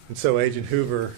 And so, Agent Hoover,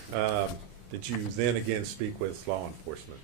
did you then again speak with law enforcement?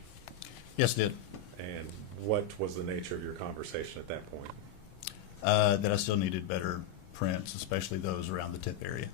Yes, I did. And what was the nature of your conversation at that point? That I still needed better prints, especially those around the tip area.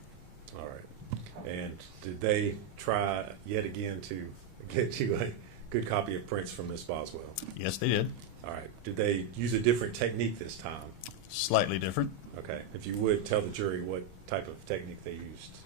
All right. And did they try yet again to get you a good copy of prints from Miss Boswell? Yes, they did. All right. Did they use a different technique this time? Slightly different. Okay. If you would tell the jury what type of technique they used.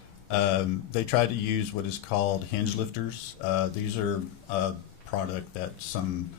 They tried to use what is called hinge lifters. These are a product that some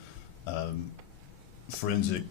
forensic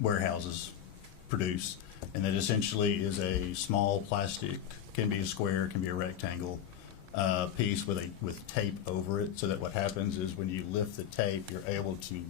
warehouses produce, and it essentially is a small plastic, can be a square, can be a rectangle piece with tape over it, so that what happens is when you lift the tape, you're able to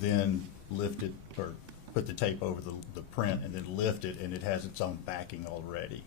then lift it or put the tape over the print and then lift it, and it has its own backing already.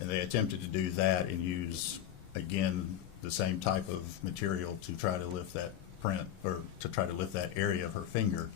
And they attempted to do that and use, again, the same type of material to try to lift that print, or to try to lift that area of her finger,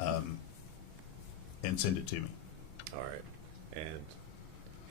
and send it to me. All right. And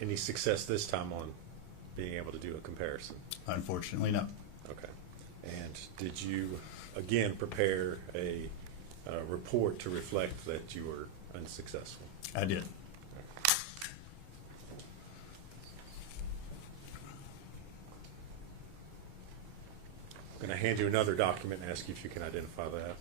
any success this time on being able to do a comparison? Unfortunately, no. Okay. And did you, again, prepare a report to reflect that you were unsuccessful? I did. I'm going to hand you another document and ask you if you can identify that.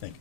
Thank you.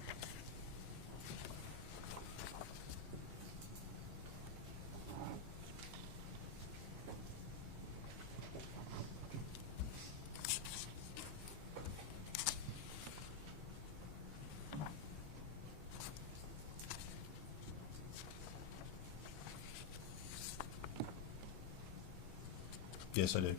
Yes, I do. And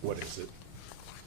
what is it?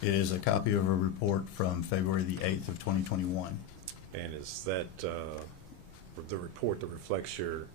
It is a copy of a report from February the 8th of 2021. And is that the report that reflects your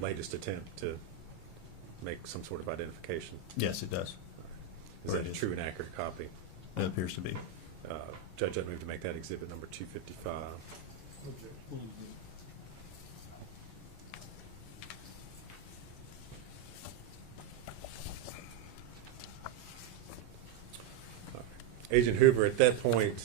latest attempt to make some sort of identification? Yes, it does. Is Or that it a is. true and accurate copy? It appears to be. Judge, I'd move to make that exhibit number 255. Agent Hoover, at that point,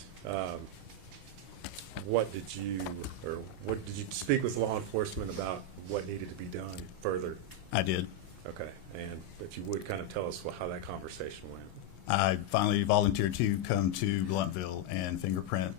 what did you speak with law enforcement about what needed to be done further? I did. Okay, and if you would kind of tell us how that conversation went. I finally volunteered to come to Bluntville and fingerprint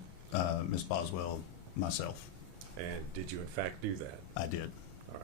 Ms. Boswell myself. And did you in fact do that? I did. All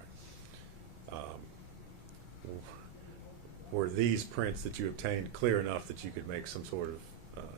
right. Were these prints that you obtained clear enough that you could make some sort of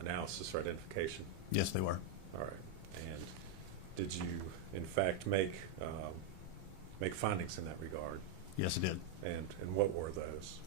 analysis or identification? Yes, they were. All right. And did you in fact make findings in that regard? Yes, I did. And what were those?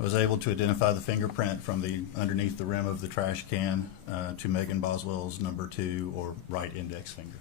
I was able to identify the fingerprint from the underneath the rim of the trash can to Megan Boswell's number 2 or right index finger.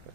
Okay.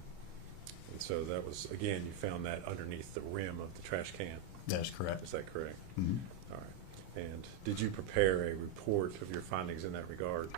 And so that was, again, you found that underneath the rim of the trash can? That is correct. Is that correct? Mm-hmm. All right. And did you prepare a report of your findings in that regard?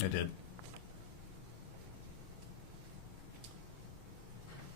I did.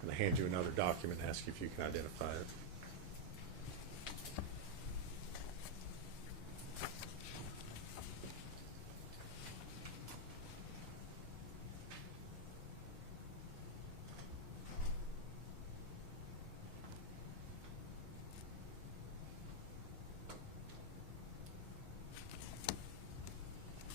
And I hand you another document and ask you if you can identify it.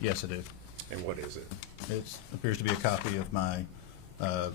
Yes, I do. And what is it? It appears to be a copy of my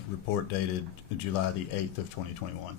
report dated July the 8th of 2021.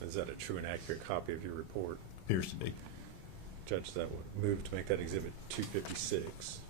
Is that a true and accurate copy of your report? Appears to be. Judge, that would move to make that exhibit 256.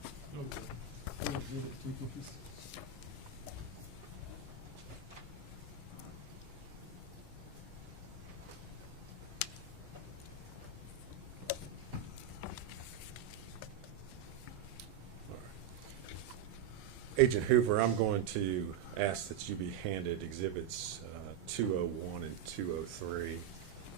Agent Hoover, I'm going to ask that you be handed exhibits 201 and 203.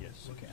Yes, you can.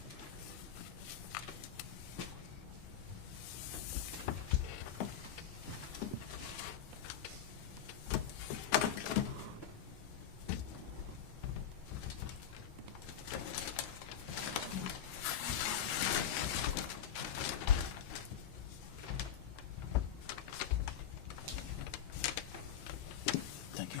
Thank you.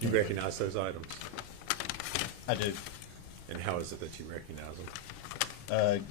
Do you recognize those items? I do. And how is it that you recognize them?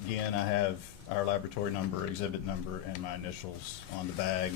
Again, I have our laboratory number, exhibit number, and my initials on the bag,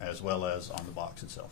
as well as on the box itself.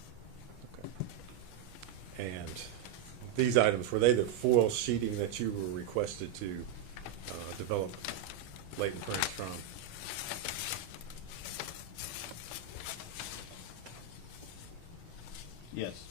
Okay. And these items, were they the foil sheeting that you were requested to develop latent prints from? Yes.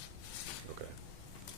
Okay.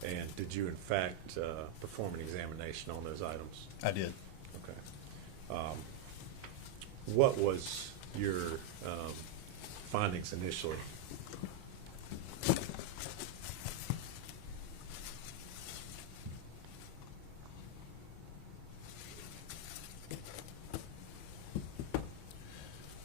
And did you in fact perform an examination on those items? I did. Okay. What was your findings initially?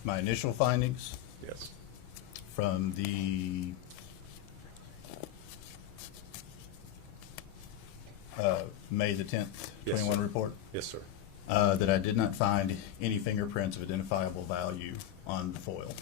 My initial findings Yes. from the May the 10th, Yes, 21 sir. report, Yes, sir. that I did not find any fingerprints of identifiable value on the foil.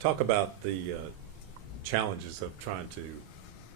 Talk about the challenges of trying to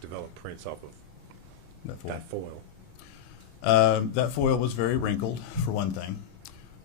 develop prints off of that foil. That foil was very wrinkled, for one thing,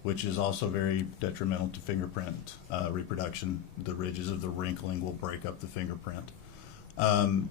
which is also very detrimental to fingerprint reproduction. The ridges of the wrinkling will break up the fingerprint.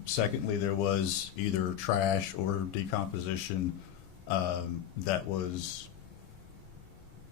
Secondly, there was either trash or decomposition that was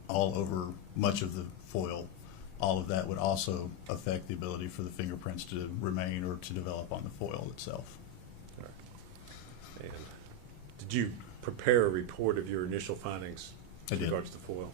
all over much of the foil. All of that would also affect the ability for the fingerprints to remain or to develop on the foil itself. All right. And did you prepare a report of your initial findings I in did. regards to the foil?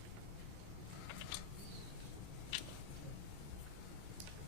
I'm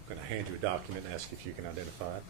going to hand you a document and ask if you can identify it.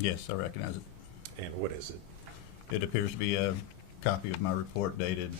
Yes, I recognize it. And what is it? It appears to be a copy of my report dated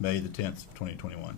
May the 10th, 2021. All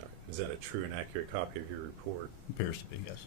right. Is that a true and accurate copy of your report? Appears to be, yes.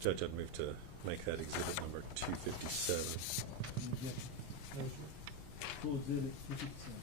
Judge, I'd move to make that exhibit number 257. Full exhibit, 257.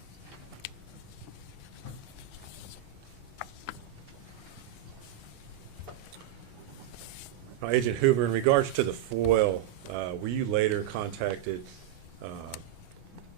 Now, Agent Hoover, in regards to the foil, were you later contacted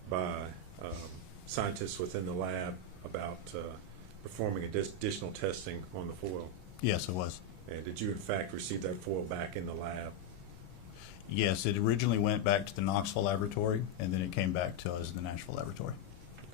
by scientists within the lab about performing additional testing on the foil? Yes, it was. And did you in fact receive that foil back in the lab? Yes, it originally went back to the Knoxville laboratory, and then it came back to us in the Nashville laboratory.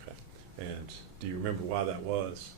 Okay. And do you remember why that was?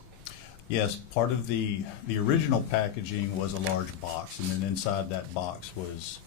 Yes, part of the original packaging was a large box, and then inside that box was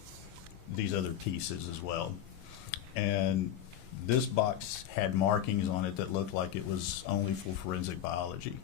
these other pieces as well. And this box had markings on it that looked like it was only for forensic biology.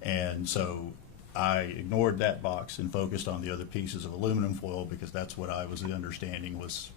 And so I ignored that box and focused on the other pieces of aluminum foil because that's what I was the understanding was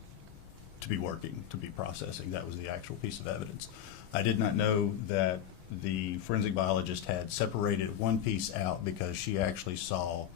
to be working, to be processing. That was the actual piece of evidence. I did not know that the forensic biologist had separated one piece out because she actually saw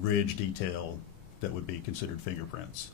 ridge detail that would be considered fingerprints.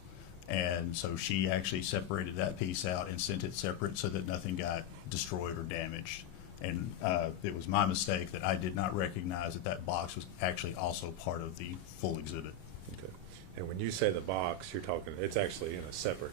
And so she actually separated that piece out and sent it separate so that nothing got destroyed or damaged. And it was my mistake that I did not recognize that that box was actually also part of the full exhibit. Okay. And when you say the box, you're talking, it's actually in a separate,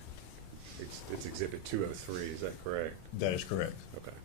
it's exhibit 203, is that correct? That is correct. Okay.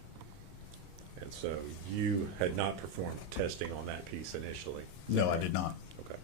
And so you had not performed testing on that piece initially? No, I did not. Okay.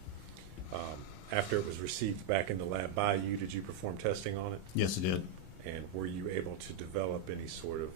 After it was received back in the lab by you, did you perform testing on it? Yes, it did. And were you able to develop any sort of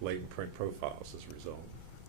latent print profiles as a result?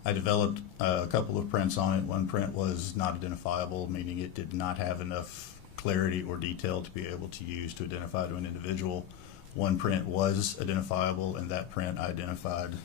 I developed a couple of prints on it. One print was not identifiable, meaning it did not have enough clarity or detail to be able to use to identify to an individual. One print was identifiable, and that print I identified.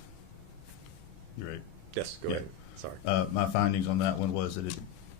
You're right. Yes, go ahead. Sorry. My findings on that one was that it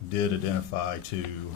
did identify to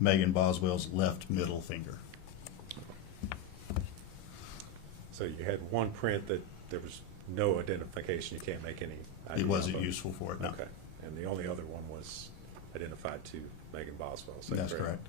Megan Boswell's left middle finger. So you had one print that there was no identification, you can't make any idea It wasn't of it. useful for it, no. Okay. And the only other one was identified to Megan Boswell, is that That's correct.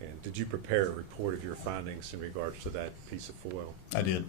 And did you prepare a report of your findings in regards to that piece of foil? I did.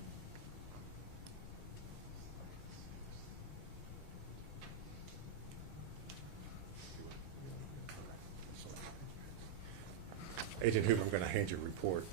Agent Hoover, I'm going to hand you a report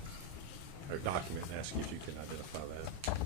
or document and ask you if you can identify that.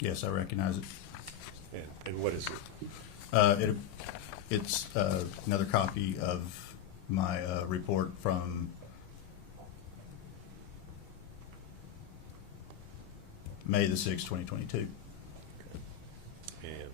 Yes, I recognize it. And what is it? It's another copy of my report from May the 6th, 2022. And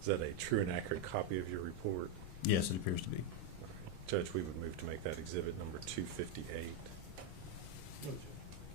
is that a true and accurate copy of your report? Yes, it appears to be. All right. Judge, we would move to make that exhibit number 258.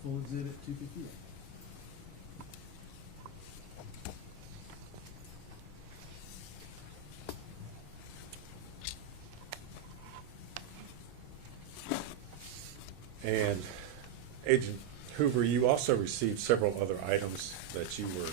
Full exhibit 258. And Agent Hoover, you also received several other items that you were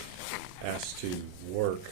asked to work,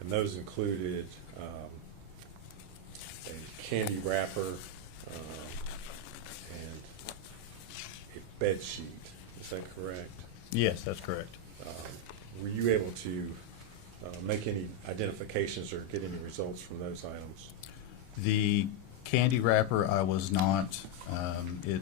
and those included a candy wrapper and a bed sheet. Is that correct? Yes, that's correct. Were you able to make any identifications or get any results from those items? The candy wrapper, I was not. It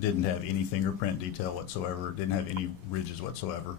didn't have any fingerprint detail whatsoever. Didn't have any ridges whatsoever.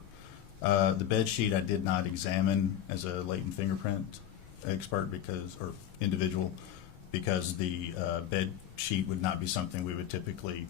The bed sheet I did not examine as a latent fingerprint expert or individual because the bed sheet would not be something we would typically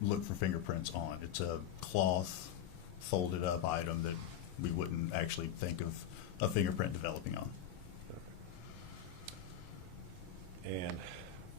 look for fingerprints on. It's a cloth folded up item that we wouldn't actually think of a fingerprint developing on. And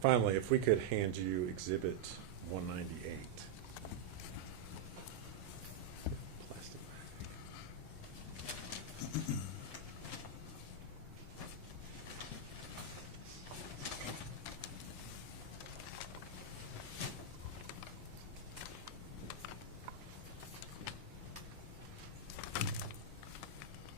finally, if we could hand you Exhibit 198. Plastic.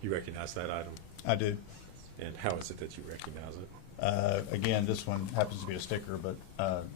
You recognize that item? I do. And how is it that you recognize it? Again, this one happens to be a sticker, but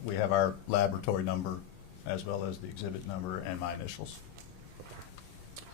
we have our laboratory number as well as the exhibit number and my initials.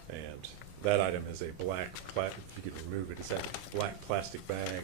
And that item is a black, if you could remove it, is that a black plastic bag?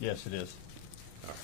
Yes, it is. All right.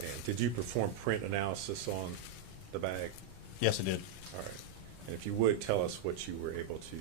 And did you perform print analysis on the bag? Yes, it did. All right. And if you would, tell us what you were able to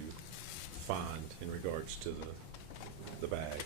find in regards to the bag.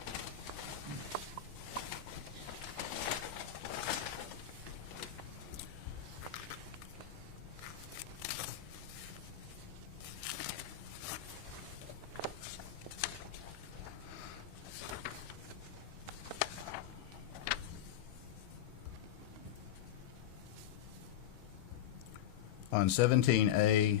On 17A,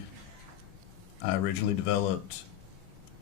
I originally developed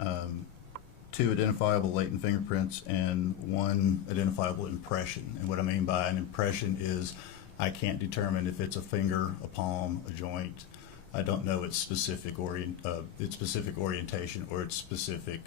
2 identifiable latent fingerprints and 1 identifiable impression. And what I mean by an impression is I can't determine if it's a finger, a palm, a joint. I don't know its specific orientation or its specific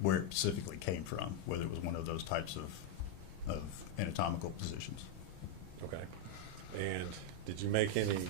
where it specifically came from, whether it was one of those types of anatomical positions. Okay. And did you make any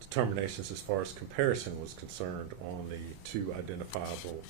determinations as far as comparison was concerned on the 2 identifiable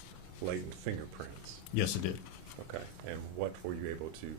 latent fingerprints? Yes, it did. Okay. And what were you able to,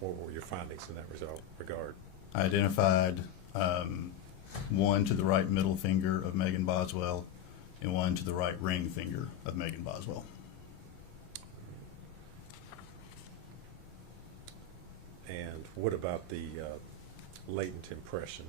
what were your findings in that regard? I identified 1 to the right middle finger of Megan Boswell and 1 to the right ring finger of Megan Boswell. And what about the latent impression?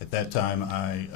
At that time, I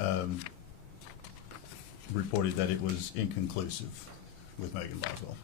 reported that it was inconclusive with Megan Boswell.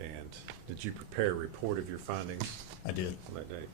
And did you prepare a report of your findings? I did. On that day?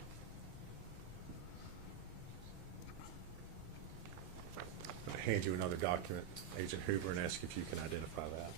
I'm going to hand you another document, Agent Hoover, and ask if you can identify that.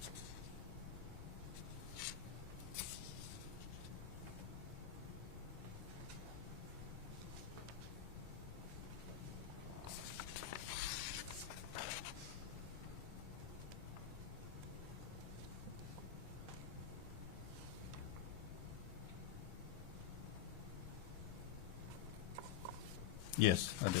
Yes, I do.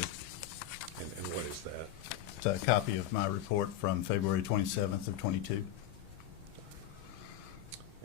And what is that? It's a copy of my report from February 27th of 22.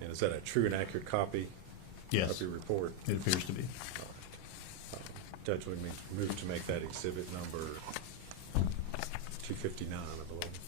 And is that a true and accurate copy Yes, of your report? it appears to be. Judge, we move to make that exhibit number 259, I believe.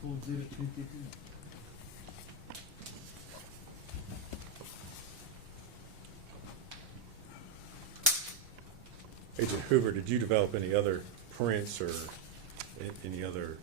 Full exhibit 259. Agent Hoover, did you develop any other prints or any other,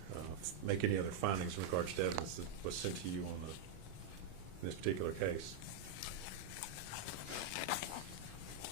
make any other findings in regards to evidence that was sent to you on in this particular case?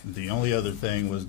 The only other thing was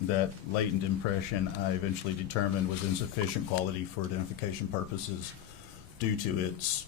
that latent impression I eventually determined was insufficient quality for identification purposes due to its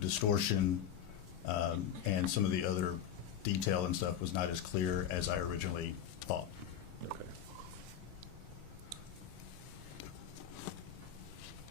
distortion, and some of the other detail and stuff was not as clear as I originally thought. Okay.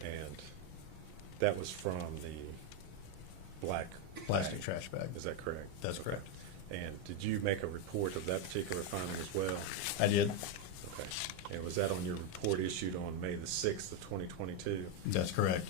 And that was from the black Plastic bag. trash bag. Is that correct? That's Okay. correct. And did you make a report of that particular finding as well? I did. Okay. And was that on your report issued on May the 6th of 2022? That's correct.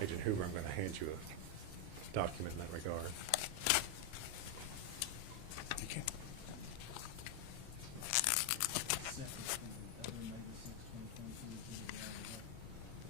Agent Hoover, I'm going to hand you a document in that regard. Okay.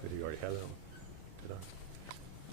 Did you already have that one? Did I?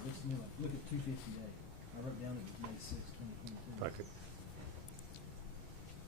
Looks to me like, look at 258. I wrote down it was May 6, 2022. If I could.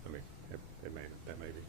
I mean, that may be.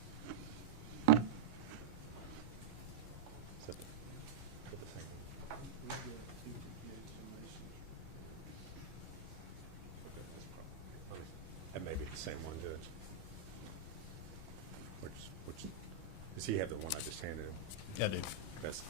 Is that the same one? Okay, that's probably, that may be the same one, Judge. Which, does he have the one I just handed him? Yeah, I do. That's.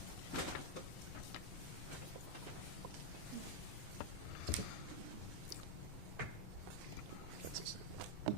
That's the same one.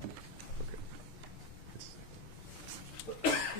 Okay. It's the same one.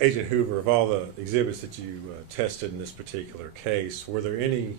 Agent Hoover, of all the exhibits that you tested in this particular case, were there any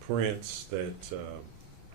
prints that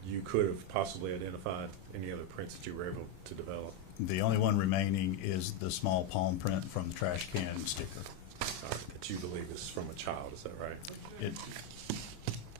you could have possibly identified? Any other prints that you were able to develop? The only one remaining is the small palm print from the trash can sticker. That you believe is from a child, is that right? It,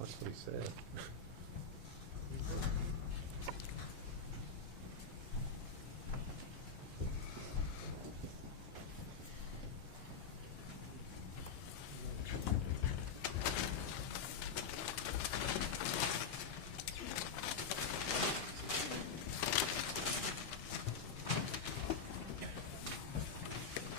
That's what he said.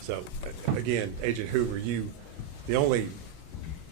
So, again, Agent Hoover, the only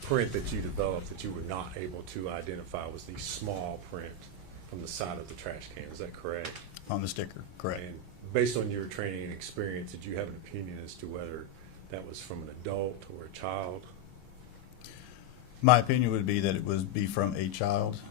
print that you developed that you were not able to identify was the small print from the side of the trash can. Is that correct? on the sticker, correct. And based on your training and experience, did you have an opinion as to whether that was from an adult or a child? My opinion would be that it would be from a child.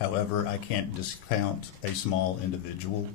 However, I can't discount a small individual.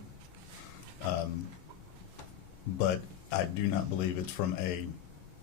But I do not believe it's from a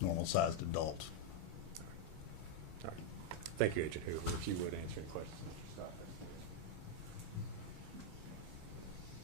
normal-sized adult. All right. Thank you, Agent Hoover. If you would answer any questions. Mr. Scott.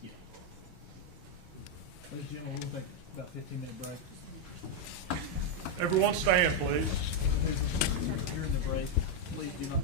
Yeah. Ladies and gentlemen, we'll take about 15-minute break. Everyone stand, please. During the break, please do not.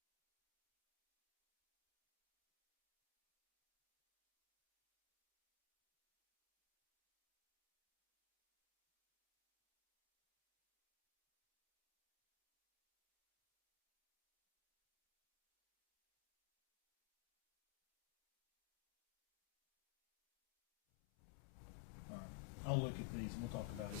these, and we'll talk about it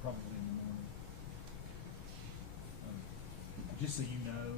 probably in the morning. Just so you know,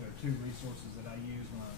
there are 2 resources that I use when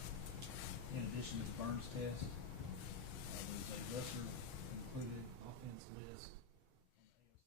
in addition to the Burns test. There's a lesser included offense list on the AOC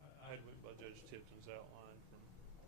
website. I had went by Judge Tipton's outline from,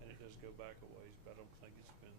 and it does go back a ways, but I don't think it's been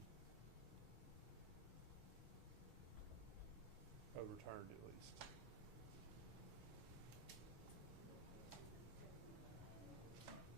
overturned at least.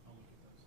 I'll look at those.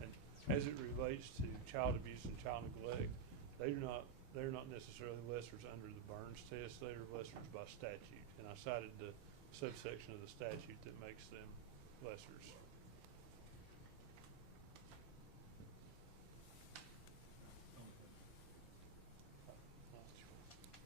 And as it relates to child abuse and child neglect, they're not necessarily lessers under the Burns test. They are lessers by statute, and I cited the subsection of the statute that makes them lessers.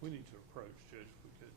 We need to approach, Judge, if we could.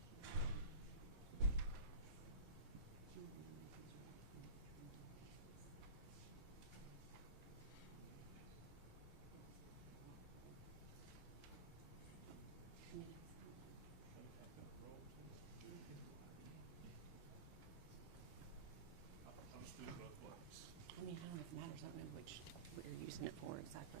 I mean, I don't know if it matters. I don't know what you're using it for exactly.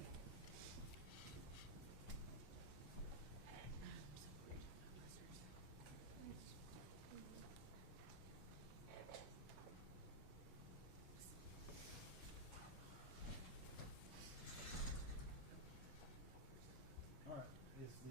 All right, is the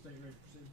state ready to proceed?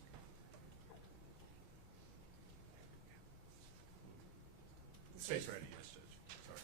State's ready, yes, Judge. Sorry.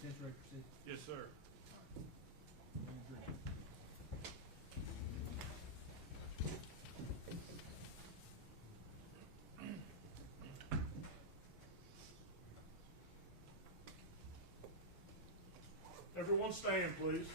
State's ready to proceed? Yes, sir. You agree? Everyone stand, please.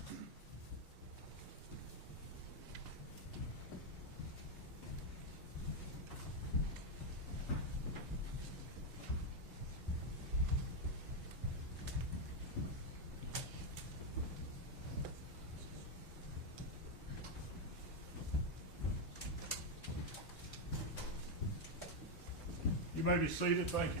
You may be seated. Thank you.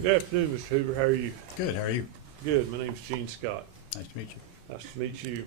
Good afternoon, Mr. Hoover. How are you? Good, how are you? Good. My name's Gene Scott. Nice to meet you. Nice to meet you.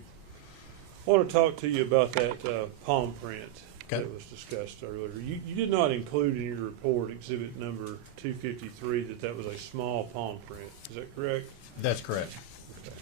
I want to talk to you about that palm print Okay. that was discussed earlier. You did not include in your report, exhibit number 253, that was a small palm print. Is that correct? That's correct. Okay.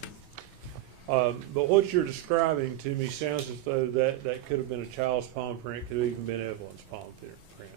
But what you're describing to me sounds as though that could have been a child's palm print, could have even been Evelyn's palm print.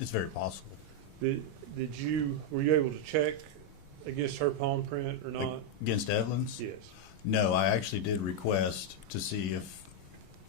It's very possible. Were you able to check against her palm print or not? Against Evelyn's? Yes. No, I actually did request to see if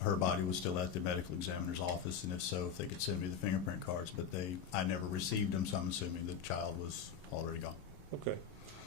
her body was still at the medical examiner's office, and if so, if they could send me the fingerprint cards, but I never received them, so I'm assuming the child was already gone. Okay.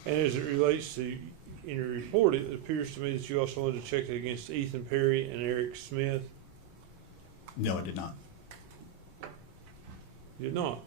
And as it relates to, in your report, it appears to me that you also wanted to check it against Ethan Perry and Eric Smith. No, I did not. You did not.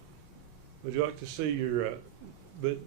Would you like to see your, but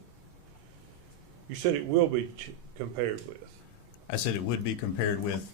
you said it will be compared with. I said it would be compared with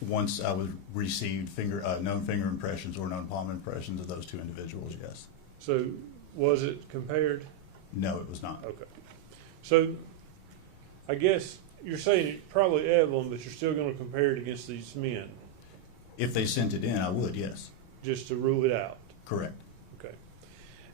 once I would receive known finger impressions or known palm impressions of those two individuals, yes. So was it compared? No, it was not. Okay. So I guess you're saying it's probably Evelyn, but you're still going to compare it against these men. If they sent it in, I would, yes. Just to rule it out. Correct. Okay.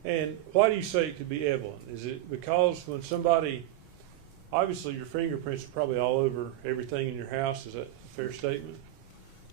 And why do you say it could be Evelyn? Is it because when somebody, obviously your fingerprints are probably all over everything in your house, is that a fair statement?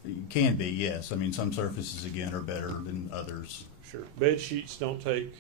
It can be, yes. I mean, some surfaces, again, are better than others. Sure. Bed sheets don't take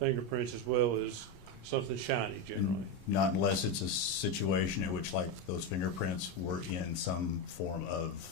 fingerprints as well as something shiny generally. Not unless it's a situation in which, like, those fingerprints were in some form of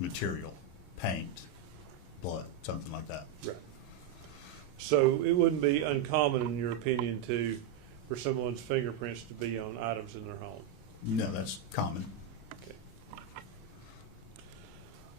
material, paint, blood, something like that. Right. So it wouldn't be uncommon, in your opinion, for someone's fingerprints to be on items in their home. No, that's common.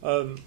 Okay.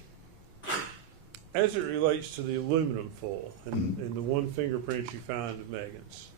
As it relates to the aluminum foil and the one fingerprint you find of Megan's,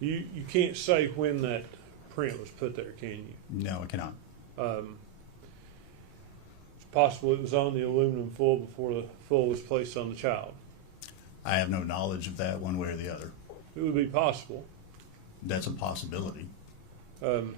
you can't say when that print was put there, can you? No, I cannot. It's possible it was on the aluminum foil before the foil was placed on the child. I have no knowledge of that one way or the other. It would be possible. That's a possibility. And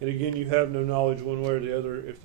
again, you have no knowledge one way or the other if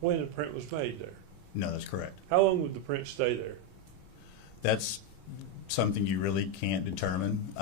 when the print was made there. No, that's correct. How long would the print stay there? That's something you really can't determine,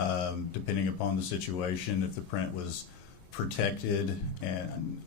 depending upon the situation. If the print was protected and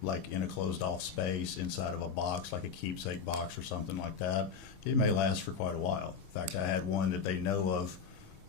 like in a closed off space inside of a box, like a keepsake box or something like that, it may last for quite a while. In fact, I had one that they know of.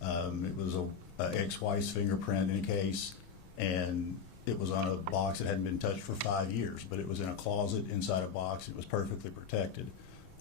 It was a ex-wife's fingerprint in a case, and it was on a box that hadn't been touched for 5 years, but it was in a closet inside a box. It was perfectly protected.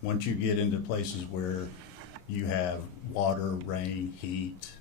Once you get into places where you have water, rain, heat,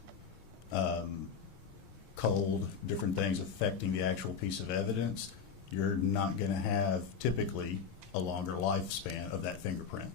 cold, different things affecting the actual piece of evidence, you're not going to have typically a longer lifespan of that fingerprint.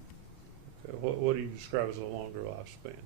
Okay, what do you describe as a longer lifespan?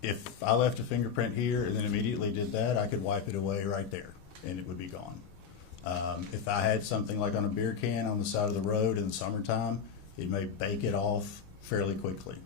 If I left a fingerprint here and then immediately did that, I could wipe it away right there and it would be gone. If I had something like on a beer can on the side of the road in the summertime, it may bake it off fairly quickly.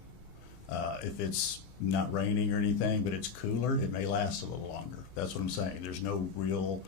If it's not raining or anything, but it's cooler, it may last a little longer. That's what I'm saying. There's no real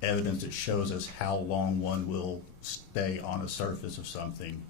evidence that shows us how long one will stay on a surface of something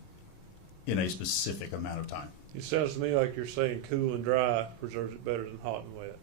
in a specific amount of time. It sounds to me like you're saying cool and dry preserves it better than hot and wet.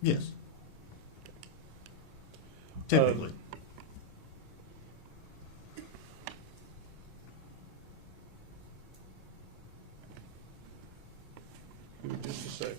Yes. Typically. Give me just a second.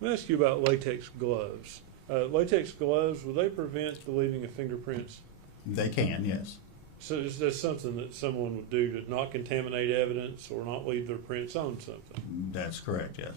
Let me ask you about latex gloves. Latex gloves, will they prevent the leaving of fingerprints? They can, yes. So is that something that someone would do to not contaminate evidence or not leave their prints on something? That's correct, yes.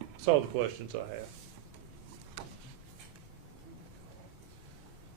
That's all the questions I have.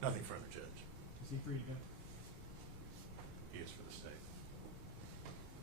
Nothing further, Judge. Is he free to go? He is for the state.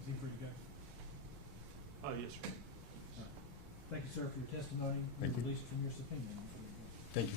Is he free to go? Oh, yes, sir. Thank you, sir, for your testimony. Thank You're you. released from your subpoena. Thank you.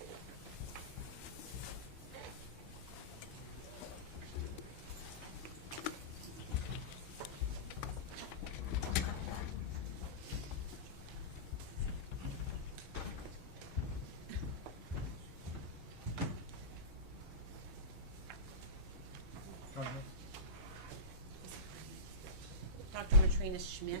Dr. Matrina Schmidt.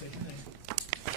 Say your name.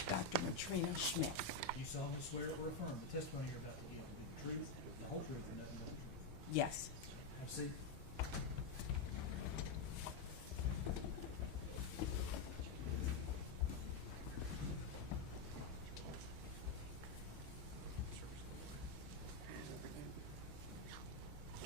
Dr. Matrina Schmidt. You solemnly swear or affirm the testimony you're about to give will be the truth, the whole truth, and nothing but the truth. Yes. Have a seat.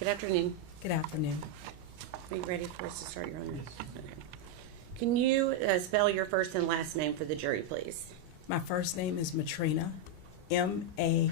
afternoon. Good afternoon. Are you ready for us to start, Your Honor? Yes. Okay. Can you spell your first and last name for the jury, please? My first name is Matrina, M-A-T-R-I-N-A.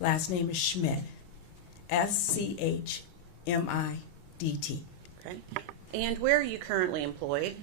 Last name is Schmidt, S-C-H-M-I-D-T. Okay. And where are you currently employed?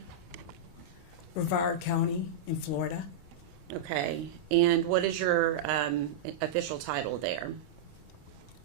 Brevard County in Florida. Okay. And what is your official title there?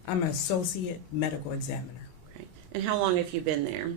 I'm an associate medical examiner. Okay. And how long have you been there?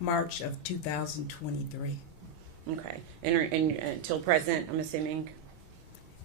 March of 2023. Okay. And until present, I'm assuming?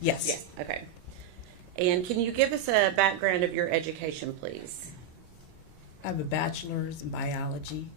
Yes. Yes. Okay. And can you give us a background of your education, please? I have a bachelor's in biology.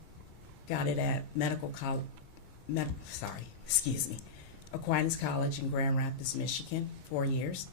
Got it at Aquinas College in Grand Rapids, Michigan, 4 years.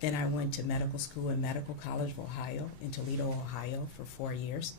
Then I went to medical school at Medical College of Ohio in Toledo, Ohio for 4 years.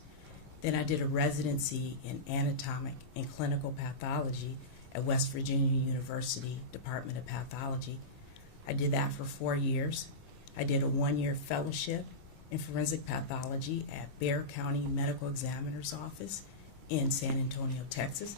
Then I did a residency in anatomic and clinical pathology at West Virginia University Department of Pathology. I did that for 4 years. I did a 1-year fellowship in forensic pathology at Bexar County Medical Examiner's Office in San Antonio, Texas.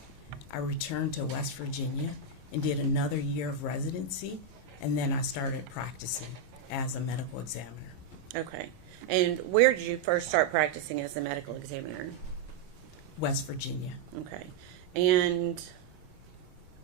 I returned to West Virginia and did another year of residency, and then I started practicing as a medical examiner. Okay. And where did you first start practicing as a medical examiner? West Virginia. Okay. And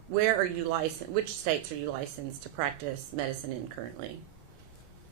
where are you licensed? Which states are you licensed to practice medicine in currently?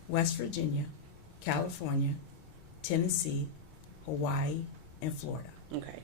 West Virginia, California, Tennessee, Hawaii, and Florida. Okay.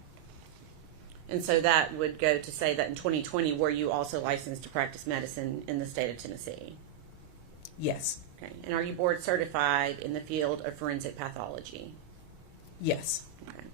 And so that would go to say that in 2020, were you also licensed to practice medicine in the state of Tennessee? Yes. Okay. And are you board certified in the field of forensic pathology? Yes. Okay.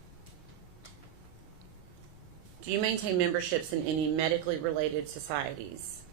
Do you maintain memberships in any medically related societies?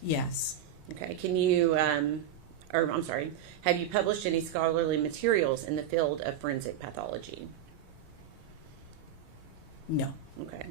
Yes. Okay. Can you, have you published any scholarly materials in the field of forensic pathology? No. Okay.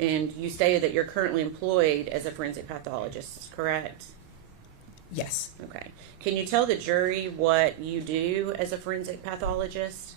And you stated that you're currently employed as a forensic pathologist, correct? Yes. Okay. Can you tell the jury what you do as a forensic pathologist?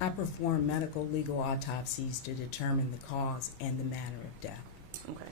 I perform medical legal autopsies to determine the cause and the manner of death. Okay.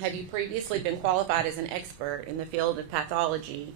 Have you previously been qualified as an expert in the field of pathology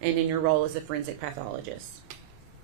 and in your role as a forensic pathologist?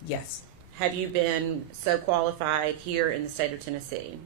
Yes. Have you been so qualified here in the state of Tennessee?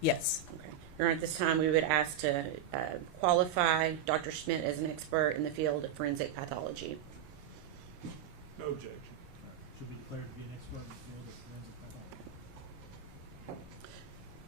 Yes. Okay. Your Honor, at this time we would ask to qualify Dr. Schmidt as an expert in the field of forensic pathology. No objection. Should be declared to be an expert in the field of forensic pathology.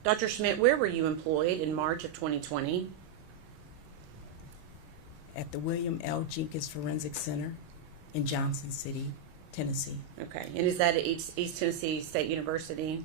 Dr. Schmidt, where were you employed in March of 2020? At the William L. Jenkins Forensic Center in Johnson City, Tennessee. Okay. And is that at East Tennessee State University?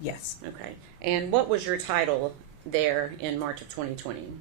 Yes. Okay. And what was your title there in March of 2020?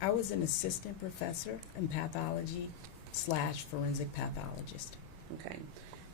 I was an assistant professor in pathology / forensic pathologist. Okay.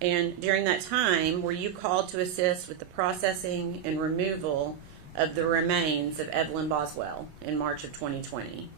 And during that time, were you called to assist with the processing and removal of the remains of Evelyn Boswell in March of 2020?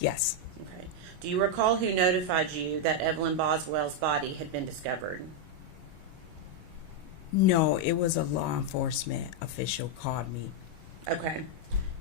Yes. Okay. Do you recall who notified you that Evelyn Boswell's body had been discovered? No, it was a law enforcement official called me. Okay.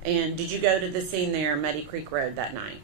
And did you go to the scene there, Muddy Creek Road, that night?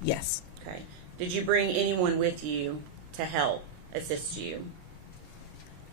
Yes. Okay. Did you bring anyone with you to help assist you?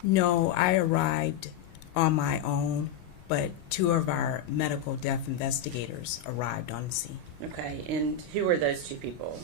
No, I arrived on my own, but 2 of our medical death investigators arrived on the scene. Okay. And who were those 2 people?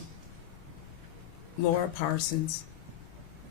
Laura Parsons,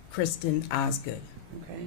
Kristen Osgood. Okay.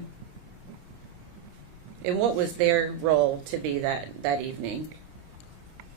And what was their role to be that evening?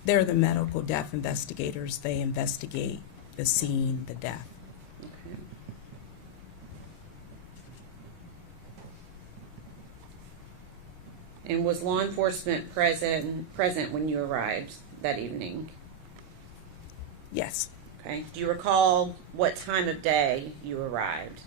They're the medical death investigators. They investigate the scene, the death. Okay. And was law enforcement present when you arrived that evening? Yes. Okay. Do you recall what time of day you arrived?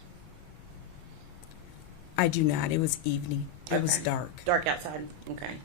I do not. It was evening. It was Okay. dark. Dark outside. Okay.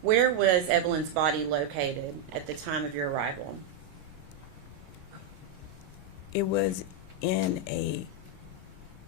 Where was Evelyn's body located at the time of your arrival? It was in a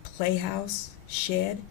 playhouse shed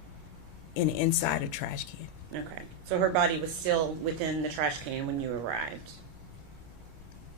and inside a trash can. Okay. So her body was still within the trash can when you arrived?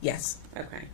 Yes. Okay.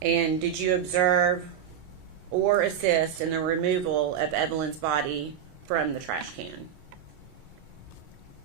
And did you observe or assist in the removal of Evelyn's body from the trash can?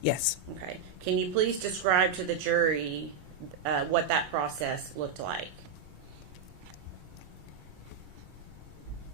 Yes. Okay. Can you please describe to the jury what that process looked like?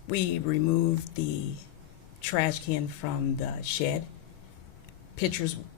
We removed the trash can from the shed.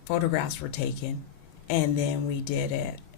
Photographs were taken, and then we did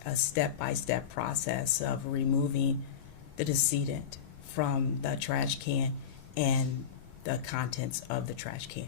a step-by-step process of removing the decedent from the trash can and the contents of the trash can.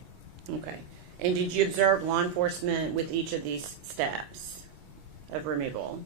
Okay. And did you observe law enforcement with each of these steps of removal?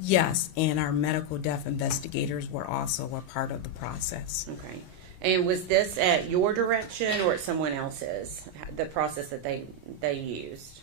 Yes, and our medical death investigators were also a part of the process. Okay. And was this at your direction or at someone else's, the process that they used?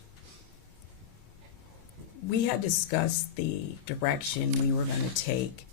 We had discussed the direction we were going to take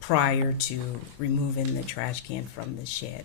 prior to removing the trash can from the shed.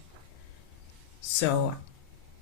So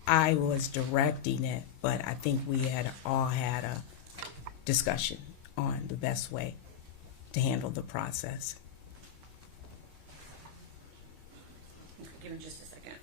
I was directing it, but I think we had all had a discussion on the best way to handle the process. Give me just a second.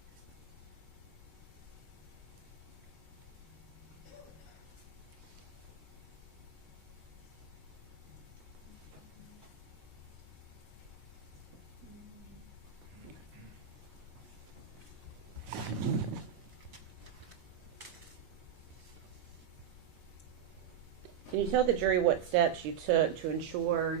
Can you tell the jury what steps you took to ensure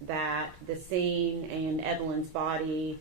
that the scene and Evelyn's body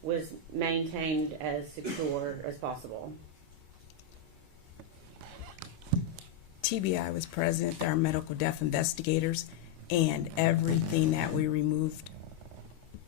was maintained as secure as possible? TBI was present, our medical death investigators, and everything that we removed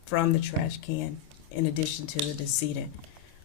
from the trash can, in addition to the decedent,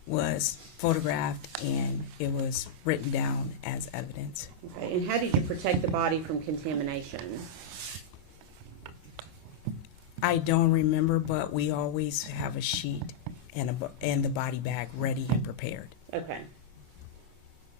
was photographed and it was written down as evidence. Okay, and how did you protect the body from contamination? I don't remember, but we always have a sheet and the body bag ready and prepared. Okay.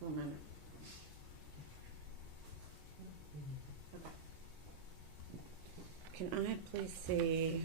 1 moment. Can I please see?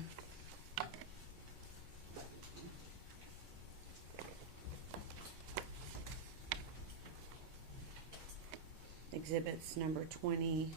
Exhibits number 20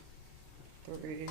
through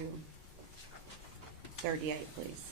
38, please.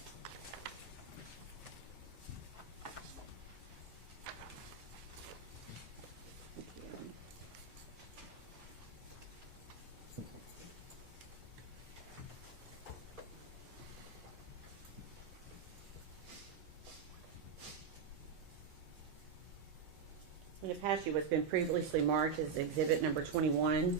In the past, what's been previously marked as exhibit number 21.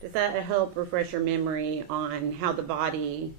Does that help refresh your memory on how the body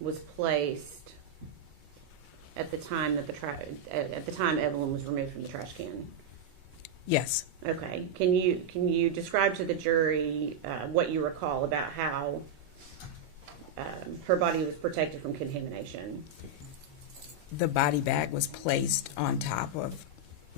was placed at the time that at the time Evelyn was removed from the trash can? Yes. Okay. Can you describe to the jury what you recall about how her body was protected from contamination? The body bag was placed on top of,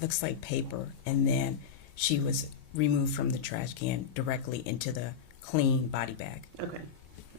looks like paper, and then she was removed from the trash can directly into the clean body bag. Okay.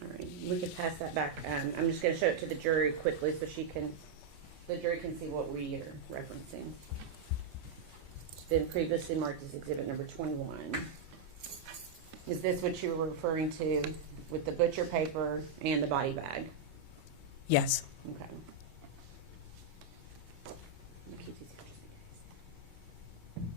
All right. We can pass that back. I'm just going to show it to the jury quickly so the jury can see what we are referencing. It's been previously marked as exhibit number 21. Is this what you were referring to with the butcher paper and the body bag? Yes. Okay.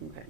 Okay.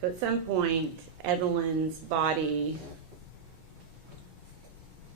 So at some point, Evelyn's body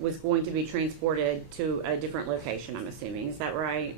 was going to be transported to a different location, I'm assuming. Is that right?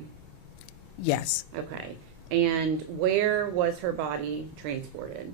Yes. Okay. And where was her body transported?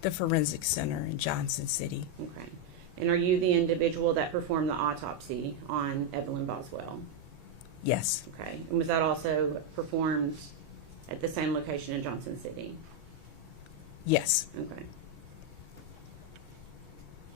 The Forensic Center in Johnson City. Okay. And are you the individual that performed the autopsy on Evelyn Boswell? Yes. Okay. And was that also performed at the same location in Johnson City? Yes. Okay.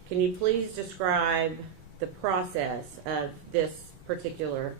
Can you please describe the process of this particular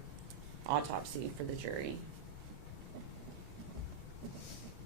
autopsy for the jury?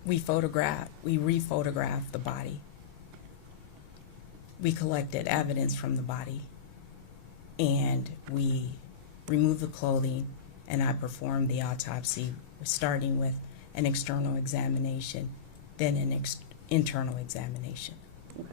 We re-photographed the body. We collected evidence from the body, and we removed the clothing, and I performed the autopsy, starting with an external examination, then an internal examination. Okay.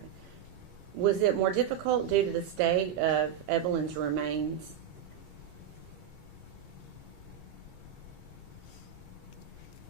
Was it more difficult due to the state of Evelyn's remains?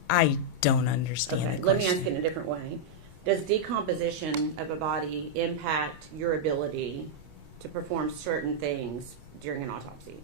I don't understand Okay, the let me question. ask it in a different way. Does decomposition of a body impact your ability to perform certain things during an autopsy?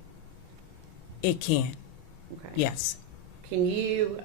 It can. Okay. Yes. Can you,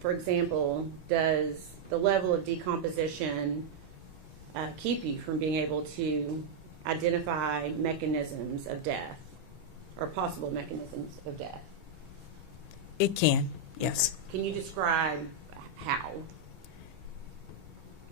for example, does the level of decomposition keep you from being able to identify mechanisms of death or possible mechanisms of death? It can. Yes. Can you describe how?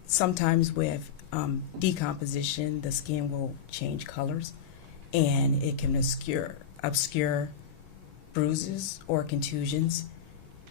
Sometimes with decomposition, the skin will change colors, and it can obscure bruises or contusions.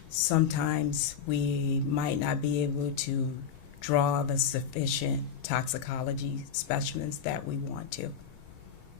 Sometimes we might not be able to draw the sufficient toxicology specimens that we want to.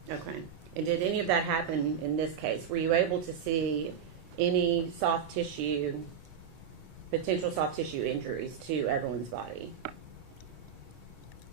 Okay. And did any of that happen in this case? Were you able to see any soft tissue, potential soft tissue injuries to Evelyn's body?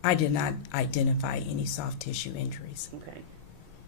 I did not identify any soft tissue injuries. Okay.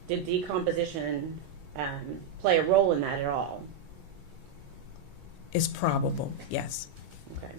Did decomposition play a role in that at all? It's probable, yes. Okay.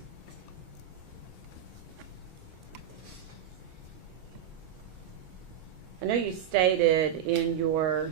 I know you stated in your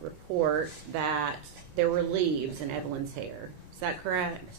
report that there were leaves in Evelyn's hair. Is that correct?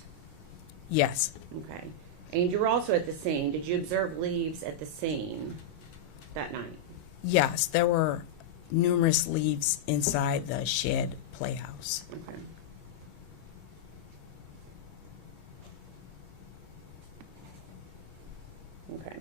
Yes. Okay. And you were also at the scene. Did you observe leaves at the scene that night? Yes, there were numerous leaves inside the shed playhouse. Okay. Okay.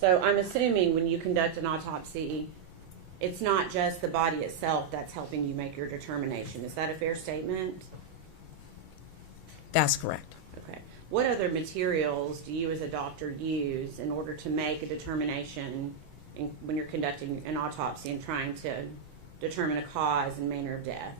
So I'm assuming when you conduct an autopsy, it's not just the body itself that's helping you make your determination. Is that a fair statement? That's correct. Okay. What other materials do you as a doctor use in order to make a determination when you're conducting an autopsy and trying to determine a cause and manner of death?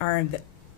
Our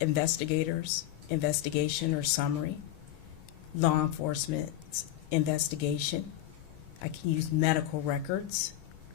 investigators' investigation or summary, law enforcement's investigation. I can use medical records,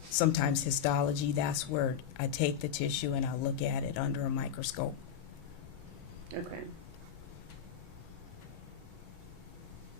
sometimes histology. That's where I take the tissue and I look at it under a microscope. Okay.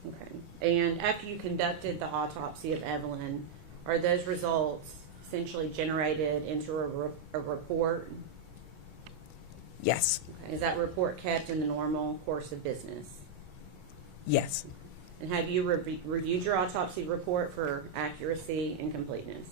Okay. And after you conducted the autopsy of Evelyn, are those results essentially generated into a report? Yes. Okay. Is that report kept in the normal course of business? Yes. And have you reviewed your autopsy report for accuracy and completeness?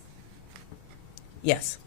Yes.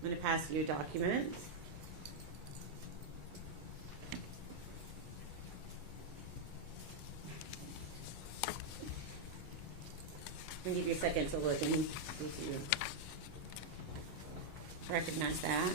I'm going to pass you a document. I'm going to give you a second to look and see if you recognize that.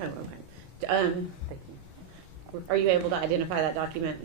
Oh, okay. Thank you. Are you able to identify that document?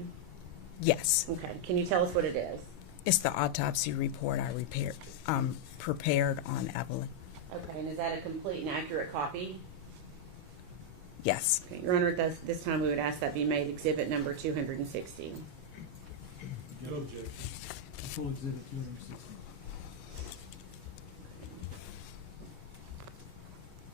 Yes. Okay. Can you tell us what it is? It's the autopsy report I prepared on Evelyn. Okay. And is that a complete and accurate copy? Yes. Okay. Your Honor, this time we would ask that be made exhibit number 260. No objection. Full exhibit 260.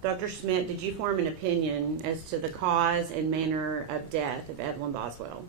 Dr. Schmidt, did you form an opinion as to the cause and manner of death of Evelyn Boswell?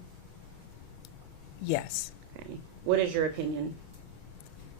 Yes. Okay. What is your opinion?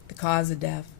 The cause of death,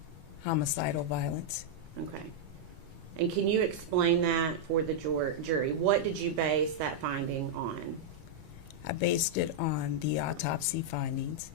homicidal violence. Okay. And can you explain that for the jury? What did you base that finding on? I based it on the autopsy findings,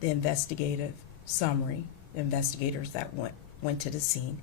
the investigative summary, the investigators that went to the scene,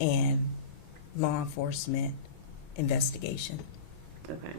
and law enforcement investigation. Okay.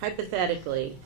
Hypothetically,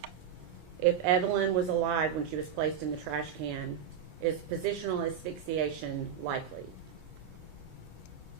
if Evelyn was alive when she was placed in the trash can, is positional asphyxiation likely?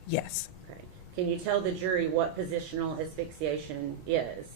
Yes. Okay. Can you tell the jury what positional asphyxiation is?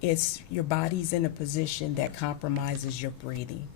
It's your body's in a position that compromises your breathing.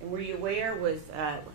And were you aware was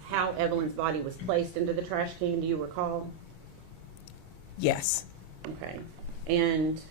how Evelyn's body was placed into the trash can? Do you recall? Yes. Okay. And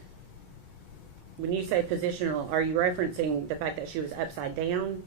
when you say positional, are you referencing the fact that she was upside down?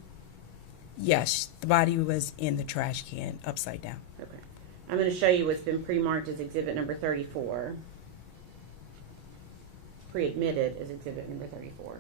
Yes, the body was in the trash can, upside down. Okay. I'm going to show you what's been pre-marked as exhibit number 34. Pre-admitted as exhibit number 34.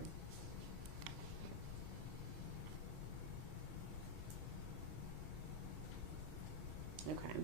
Okay.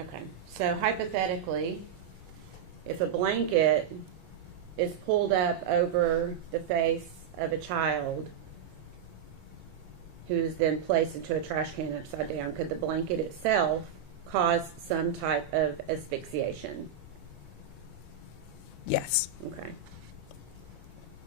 Okay. So hypothetically, if a blanket is pulled up over the face of a child who's then placed into a trash can upside down, could the blanket itself cause some type of asphyxiation? Yes. Okay.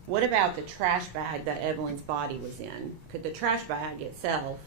What about the trash bag that Evelyn's body was in? Could the trash bag itself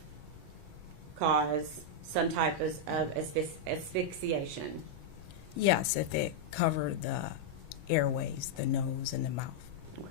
cause some type of asphyxiation? Yes, if it covered the airways, the nose and the mouth. Okay.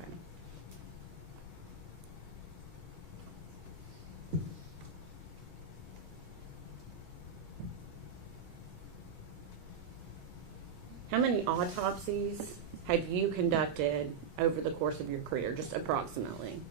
How many autopsies have you conducted over the course of your career, just approximately?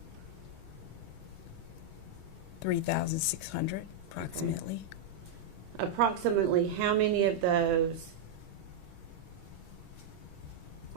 3,600, approximately. Okay. Approximately how many of those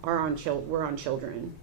are were on children?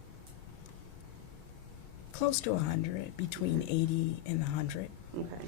Close to 100, between 80 and 100. Okay.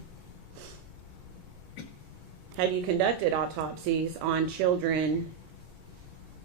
Have you conducted autopsies on children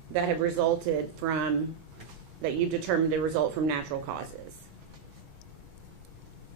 that have resulted from, that you determined to result from natural causes?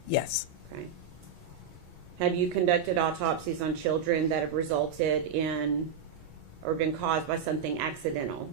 Yes. Okay. Have you conducted autopsies on children that have resulted in or been caused by something accidental?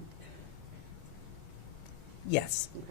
Yes. Okay.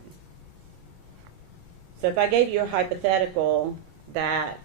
So if I gave you a hypothetical that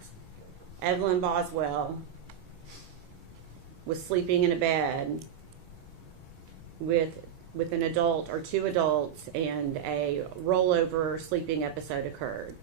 Evelyn Boswell was sleeping in a bed with an adult or two adults and a rollover sleeping episode occurred,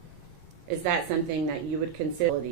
is that something that you would consider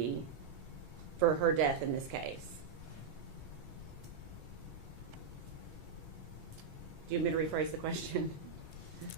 for her death in this case? Do you want me to rephrase the question?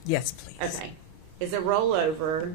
Yes, please. Okay. Is a rollover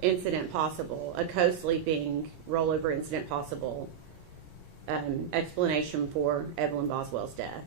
incident possible, a co-sleeping rollover incident possible, explanation for Evelyn Boswell's death?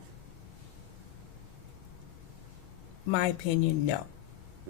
My opinion, no.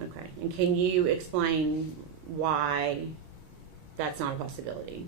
Okay. And can you explain why that's not a possibility?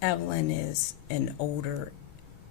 Evelyn is an older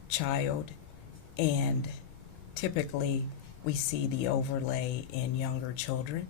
child, and typically we see the overlay in younger children.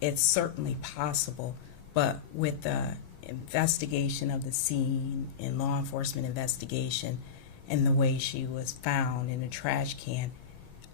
It's certainly possible, but with the investigation of the scene and law enforcement investigation and the way she was found in a trash can,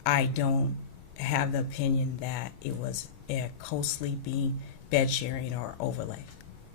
I don't have the opinion that it was a co-sleeping, bed sharing, or overlay.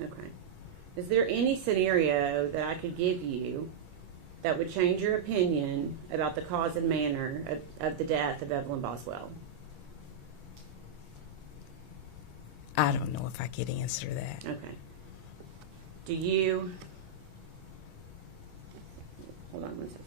Okay. Is there any scenario that I could give you that would change your opinion about the cause and manner of the death of Evelyn Boswell? I don't know if I could answer that. Okay. Do you... Hold on one second.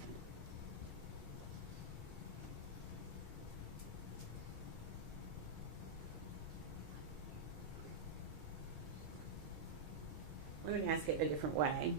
Let me ask it a different way.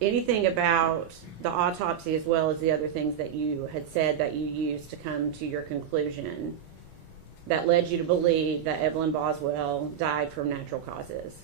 Anything about the autopsy as well as the other things that you had said that you used to come to your conclusion that led you to believe that Evelyn Boswell died from natural causes?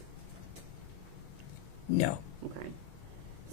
No. Okay.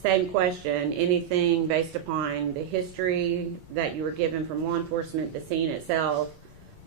Same question. Anything based upon the history that you were given from law enforcement, the scene itself,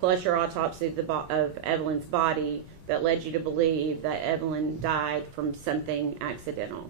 plus your autopsy of Evelyn's body that led you to believe that Evelyn died from something accidental?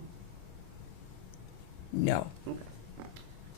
No. Okay.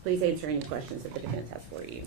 Please answer any questions that the defense has for you.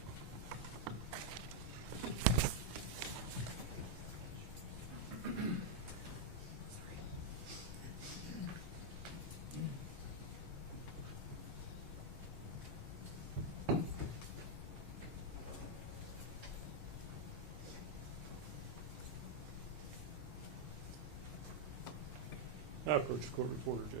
I approach the court reporter, Judge.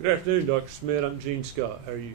Good afternoon, Dr. Smith. I'm Gene Scott. How are you?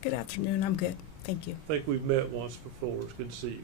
Good afternoon. I'm good. Thank you. I think we've met once before. It's good to see you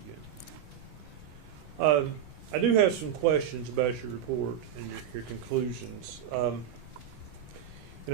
again. I do have some questions about your report and your conclusions. And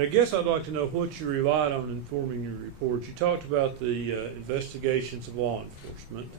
I guess I'd like to know what you relied on in forming your report. You talked about the investigations of law enforcement.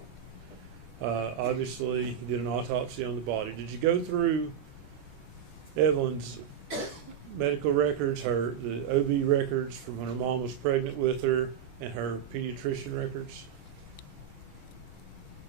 Obviously, you did an autopsy on the body. Did you go through Evelyn's medical records, the OB records from when her mom was pregnant with her, and her pediatrician records?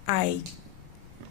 I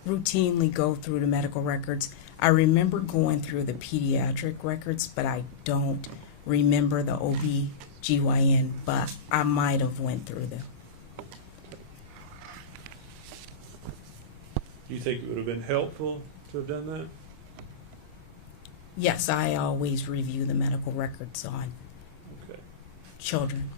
routinely go through the medical records. I remember going through the pediatric records, but I don't remember the OB/GYN, but I might have went through them. Do you think it would have been helpful to have done that? Yes, I always review the medical records on Okay. children.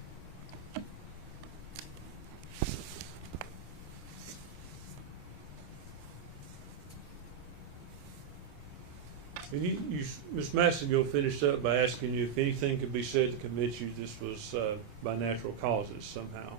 And Ms. Massengill finished up by asking you if anything could be said to convince you this was by natural causes somehow.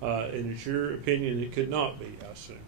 And it's your opinion it could not be, I assume.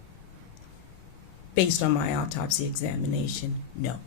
Based on my autopsy examination, no.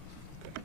Okay.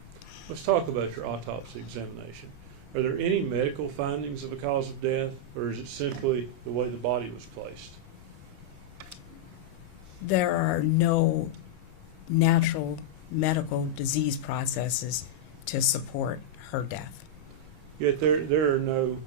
Let's talk about your autopsy examination. Are there any medical findings of a cause of death, or is it simply the way the body was placed? There are no natural medical disease processes to support her death. Yet there are no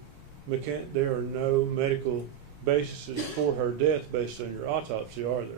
medical bases for her death based on your autopsy, are there?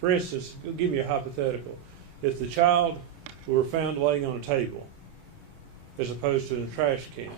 For instance, give me a hypothetical. If the child were found laying on a table as opposed to in a trash can,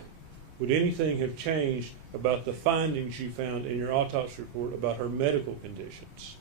would anything have changed about the findings you found in your autopsy report about her medical conditions?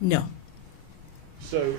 No. So,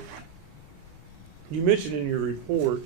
you mentioned in your report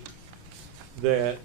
that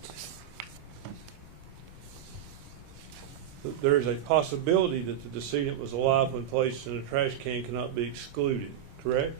that there is a possibility that the decedent was alive when placed in a trash can cannot be excluded, correct?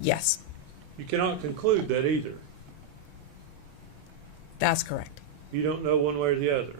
Yes, You cannot conclude that either. that's correct. You don't know one way or the other.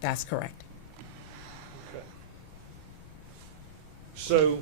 That's correct. Okay. So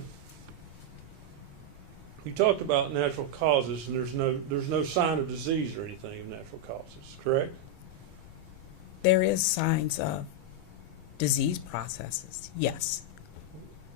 you talked about natural causes, and there's no sign of disease or anything of natural causes, correct? There is signs of disease processes. Yes.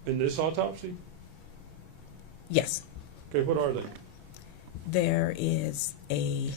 In this autopsy? Yes. Okay, what are they? There is a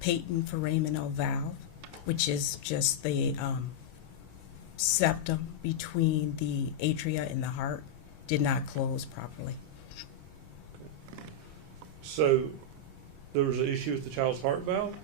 patent foraminal valve, which is just the septum between the atria and the heart, did not close properly. So there was an issue with the child's heart valve?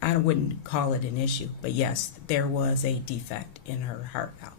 I wouldn't call it an issue, but yes, there was a defect in her heart valve.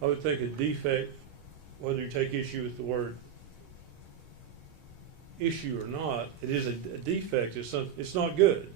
I would think a defect, whether you take issue with the word issue or not, it is a defect. It's not good.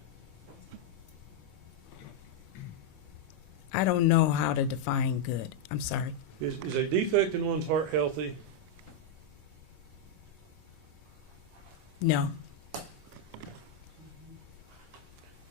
I don't know how to define good. I'm sorry. Is a defect in one's heart healthy? No.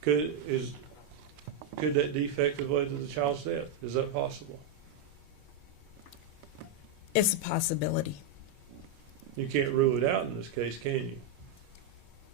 Could that defect have led to the child's death? Is that possible? It's a possibility. You can't rule it out in this case, can you?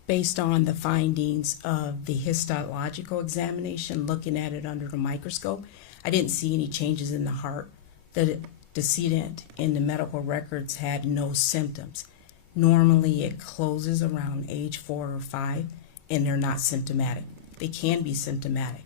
Based on the findings of the histological examination, looking at it under the microscope, I didn't see any changes in the heart. The decedent in the medical records had no symptoms. Normally it closes around age 4 or 5, and they're not symptomatic. They can be symptomatic,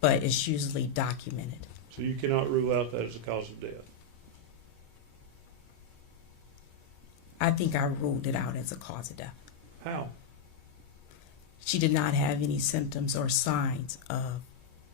but it's usually documented. So you cannot rule out that as a cause of death? I think I ruled it out as a cause of death. How? She did not have any symptoms or signs of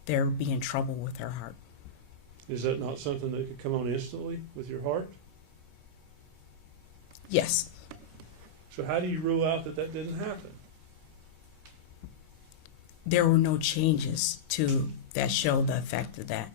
there being trouble with her heart. Is that not something that could come on instantly with your heart? Yes. So how do you rule out that that didn't happen? There were no changes to that show the effect of that.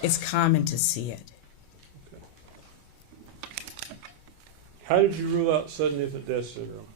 It's common to see it. Okay. How did you rule out sudden infant death syndrome?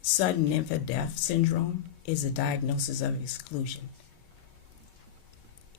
Sudden infant death syndrome is a diagnosis of exclusion.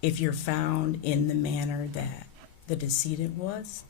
If you're found in the manner that the decedent was,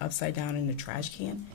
upside down in the trash can,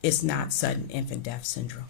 it's not sudden infant death syndrome.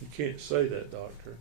You can't say that, doctor.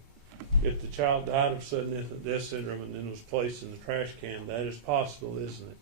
If the child died of sudden infant death syndrome and then was placed in the trash can, that is possible, isn't it?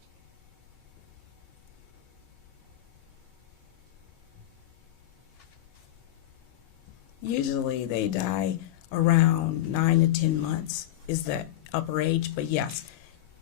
Usually they die around 9 to 10 months is the upper age, but yes,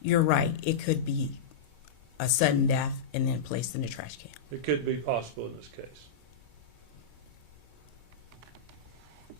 you're right. It could be a sudden death and then placed in the trash can. It could be possible in this case.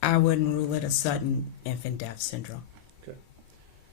I wouldn't rule it a sudden infant death syndrome. Okay.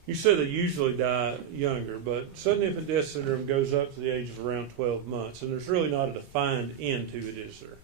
You said they usually die younger, but sudden infant death syndrome goes up to the age of around 12 months, and there's really not a defined end to it, is there?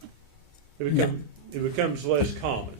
It becomes less common.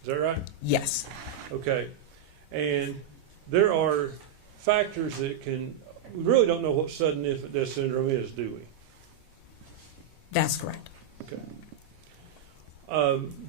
Is that right? Yes. Okay. And there are factors that we really don't know what sudden infant death syndrome is, do we? That's correct. Okay.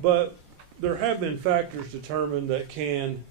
But there have been factors determined that can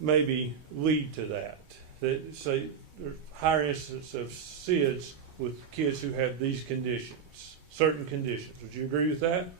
maybe lead to that. That say there's higher incidence of SIDS with kids who have these conditions, certain conditions. Would you agree with that?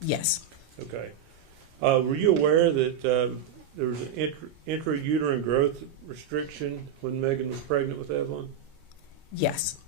Yes. Okay. Were you aware that there was an intrauterine growth restriction when Megan was pregnant with Evelyn? Yes.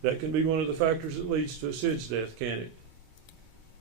That can be one of the factors that leads to a SIDS death, can it?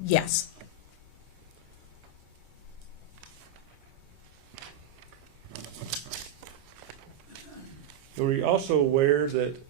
Yes. Were you also aware that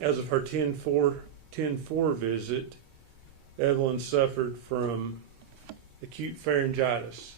as of her 10-4 visit, Evelyn suffered from acute pharyngitis?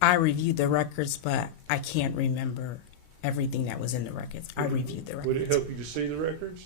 I reviewed the records, but I can't remember everything that was in the records. I reviewed the records. Would it help you to see the records?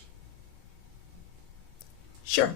Sure.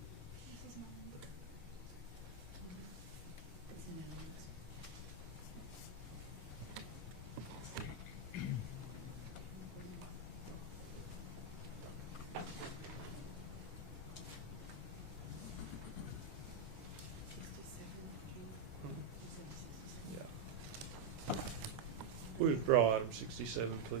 Withdraw item 67, please.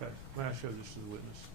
Okay, may I show this to the witness?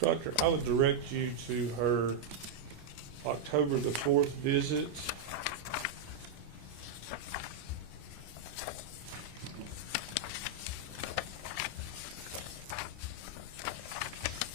Doctor, I would direct you to her October the 4th visit.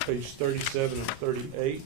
Page 37 and 38.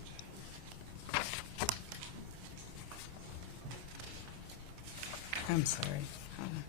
I'm sorry. Hold on.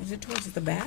Is it towards the back?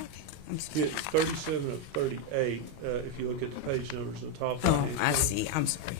I'm sorry. It's 37 of 38, if you look at the page numbers at the top. Oh, of the I see. I'm sorry.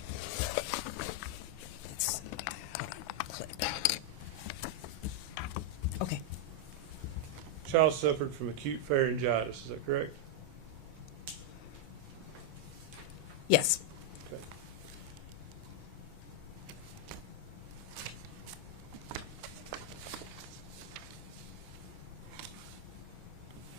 It's, hold on, clip. Okay. Child suffered from acute pharyngitis, is that correct? Yes. Okay.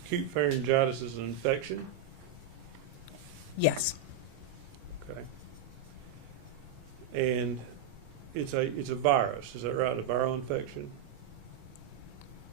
Acute pharyngitis is an infection? Yes. Okay. And it's a virus, is that right? A viral infection?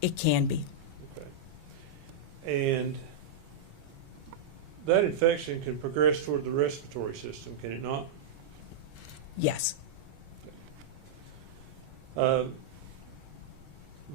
It can be. Okay. And that infection can progress toward the respiratory system, can it not? Yes. Viral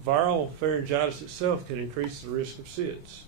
pharyngitis itself can increase the risk of SIDS.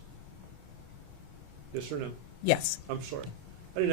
Yes or no? Yes. I'm sorry. I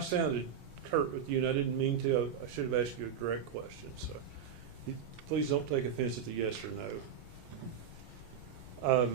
sounded curt with you and I didn't mean to. I should have asked you a direct question. So please don't take offense at the yes or no.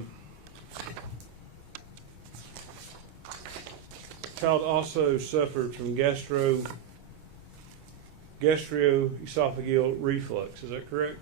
Child also suffered from gastroesophageal reflux. Is that correct?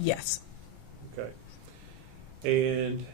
Yes. Okay. And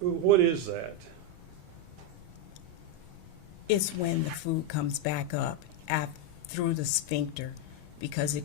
what is that? It's when the food comes back up through the sphincter, because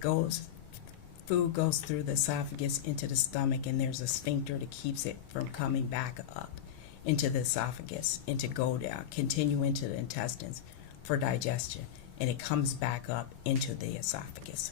food goes through the esophagus into the stomach, and there's a sphincter that keeps it from coming back up into the esophagus and to go down, continue into the intestines for digestion, and it comes back up into the esophagus.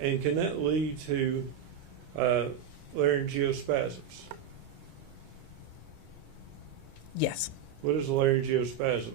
And can that lead to laryngeospasms? Yes. What is a laryngeospasm?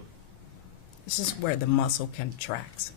This is where the muscle contracts.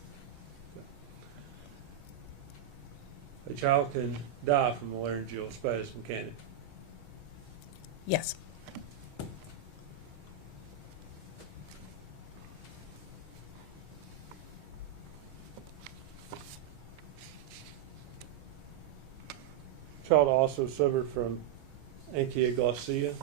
A child can die from a laryngeospasm, can it? Yes. Child also suffered from ankyglossia.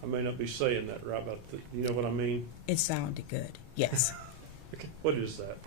I may not be saying that right, but you know what I mean? It sounded good. Yes. Okay. What is that?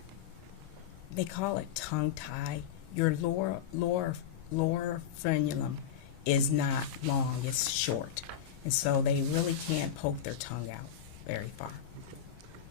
They call it tongue tie. Your lower frenulum is not long, it's short. And so they really can't poke their tongue out very far. Okay.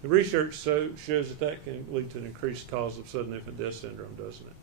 The research shows that can lead to an increased cause of sudden infant death syndrome, doesn't it?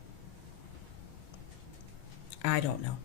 I don't know.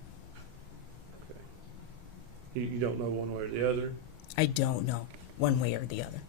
Okay. You don't know one way or the other? I don't know one way or the other.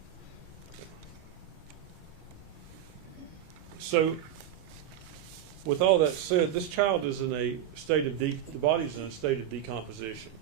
So, with all that said, this child is in a state of the body's in a state of decomposition.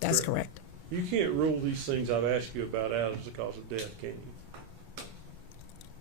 That's correct. You can't rule these things I've asked you about out as the cause of death, can you?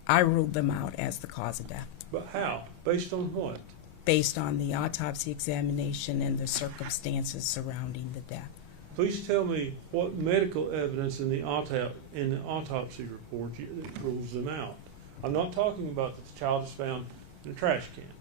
I ruled them out as the cause of death. But how? Based on what? Based on the autopsy examination and the circumstances surrounding the death. Please tell me what medical evidence in the autopsy report that rules them out. I'm not talking about that the child is found in a trash can.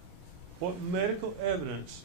What medical evidence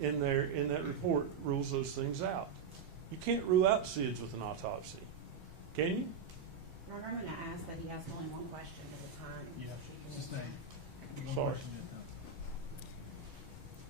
in that report rules those things out? You can't rule out SIDS with an autopsy, can you? I'm going to ask that he asks only one question at a time. Yeah, sustain. One Sorry. question at a time.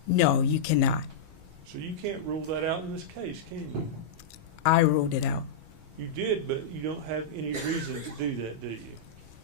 No, you cannot. So you can't rule that out in this case, can you? I ruled it out. You did, but you don't have any reason to do that, do you?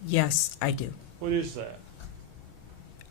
Yes, I do. What is that?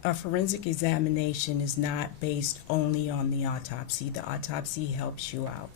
A forensic examination is not based only on the autopsy. The autopsy helps you out.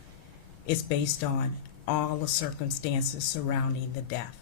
It's based on all the circumstances surrounding the death.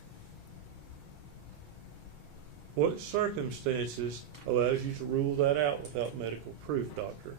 What circumstances allows you to rule that out without medical proof, doctor?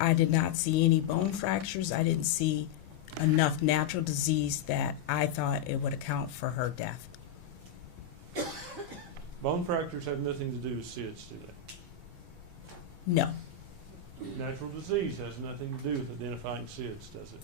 I did not see any bone fractures. I didn't see enough natural disease that I thought it would account for her death. Bone fractures have nothing to do with SIDS, do they? No. Natural disease has nothing to do with identifying SIDS, does it?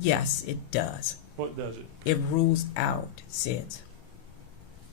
Yes, it does. What does it? It rules out SIDS.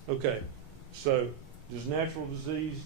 Okay, so does natural disease,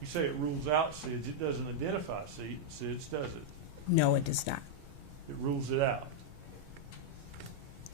you say it rules out SIDS, it doesn't identify SIDS, does it? No, it does not. It rules it out.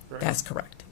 Correct? That's correct.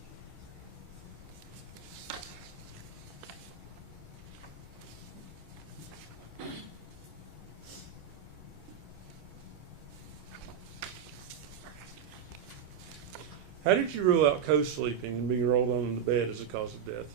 How did you rule out co-sleeping and being rolled on in the bed as a cause of death?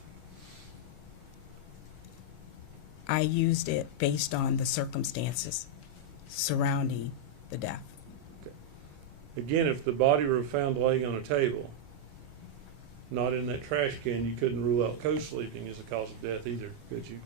I used it based on the circumstances surrounding the death. Okay. Again, if the body were found laying on a table, not in that trash can, you couldn't rule out co-sleeping as a cause of death either, could you?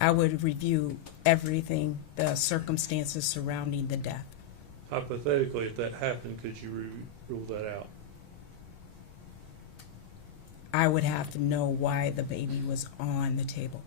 I would review everything, the circumstances surrounding the death. Hypothetically, if that happened, could you rule that out? I would have to know why the baby was on the table.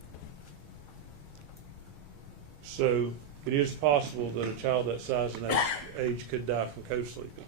So it is possible that a child that size and that age could die from co-sleeping.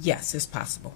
Yes, it's possible.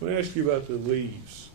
Let me ask you about the leaves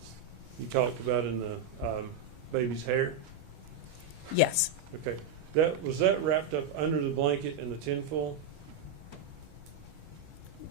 you talked about in the baby's hair. Yes. Okay. Was that wrapped up under the blanket in the tinfoil?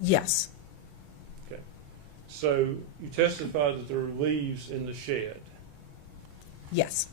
Yes. Okay. So you testified that there were leaves in the shed. Yes.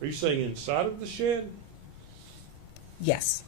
Are you saying inside of the shed? Yes.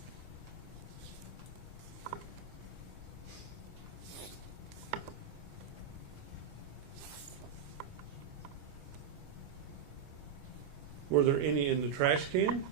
Were there any in the trash can?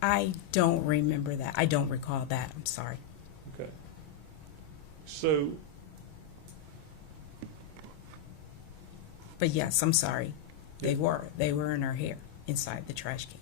I don't remember that. I don't recall that. I'm sorry. Okay. So, But yes, I'm sorry. They were in her hair inside the trash can.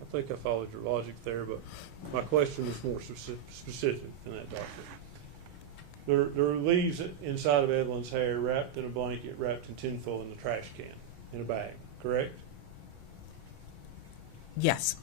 I think I followed your logic there, but my question was more specific than that, doctor. There were leaves inside of Evelyn's hair wrapped in a blanket, wrapped in tinfoil in the trash can, in a bag, correct? Yes.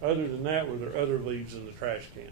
Other than that, were there other leaves in the trash can?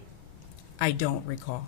I don't recall.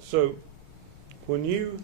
So, when you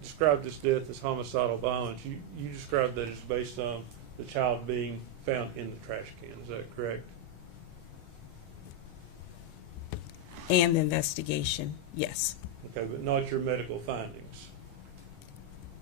described this death as homicidal violence, you described that as based on the child being found in the trash can. Is that correct? And the investigation, yes. Okay, but not your medical findings.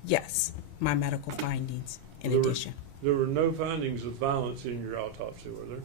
Yes, my medical findings in There were- addition. There were no findings of violence in your autopsy, were there?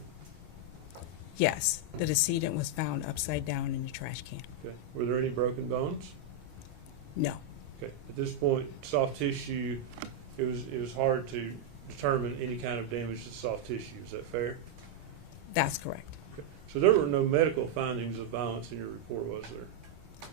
Yes, the decedent was found upside down in the trash can. Okay. Were there any broken bones? No. Okay. At this point, soft tissue, it was hard to determine any kind of damage to soft tissue. Is that fair? That's correct. Okay. So there were no medical findings of violence in your report, was there?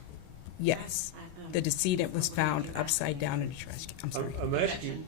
Yes, the decedent was found upside down in the trash can. I'm sorry. I'm asking.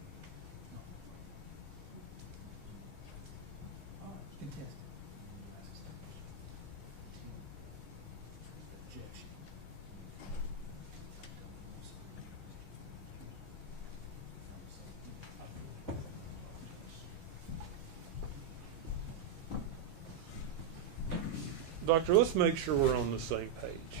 Doctor, let's make sure we're on the same page.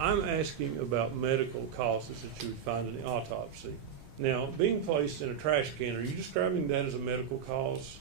I'm asking about medical causes that you would find in the autopsy. Now, being placed in a trash can, are you describing that as a medical cause?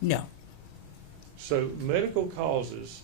No. So medical causes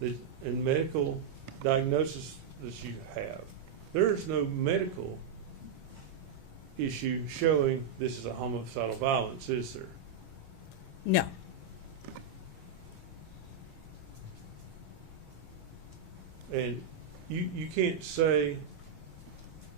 that, and medical diagnosis that you have, there is no medical issue showing this is a homicidal violence, is there? No. And you can't say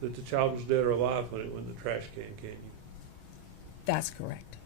that the child was dead or alive when it went in the trash can you? That's correct.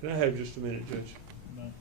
Can I have just a minute, Judge? No.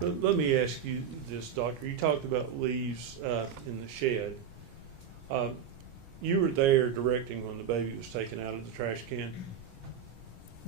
Let me ask you this, Doctor. You talked about leaves in the shed. You were there directing when the baby was taken out of the trash can,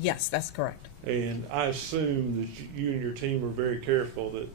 Yes, that's correct. and I assume that you and your team were very careful that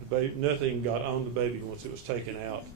the baby, nothing got on the baby once it was taken out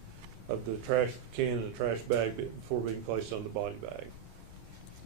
of the trash can and the trash bag before being placed on the body bag.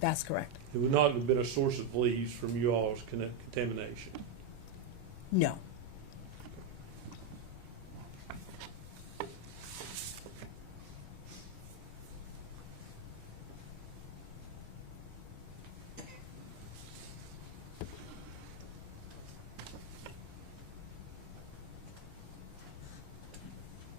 That's correct. It would not have been a source of leaves from you all's contamination. No.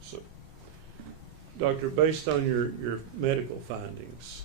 So, Doctor, based on your medical findings,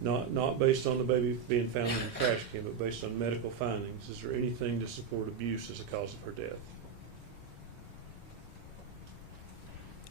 not based on the baby being found in the trash can, but based on medical findings, is there anything to support abuse as a cause of her death?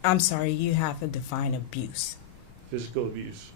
I'm sorry, you have to define abuse. Physical abuse.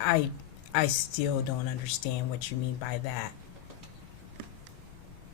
I still don't understand what you mean by that.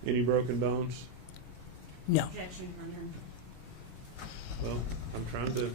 Any broken bones? No. Well, I'm trying to.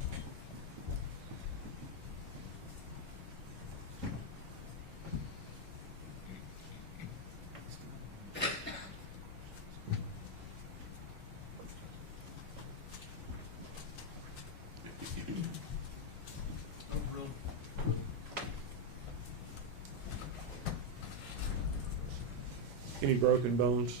Any broken bones?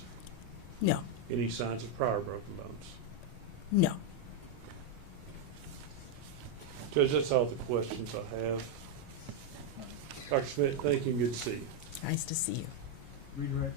No. Any signs of prior broken bones? No. Judge, that's all the questions I have. Dr. Smith, thank you and good to see you. Nice to see you. Redirect.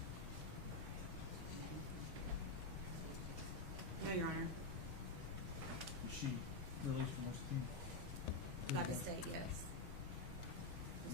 No, Your Honor. Is she released from this team? Like I state, yes.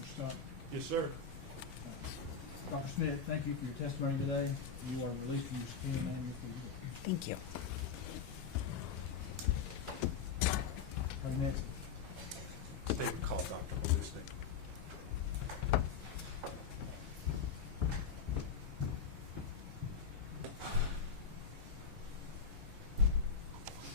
Mr. Scott? Yes, sir. Dr. Smith, thank you for your testimony today. You are released from your subpoena and your plea. Thank you. Next. David, call Dr. Ballistic.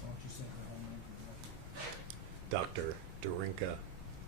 Why don't you say her whole name for the record? Dr. Darinka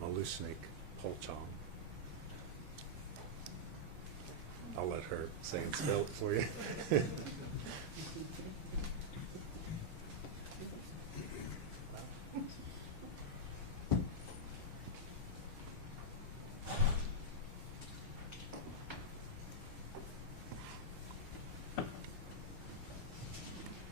Malusnik Polchong. I'll let her say and spell it for you.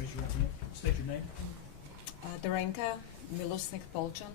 Raise your right hand. State your name. Darenka Milosnik Polchan.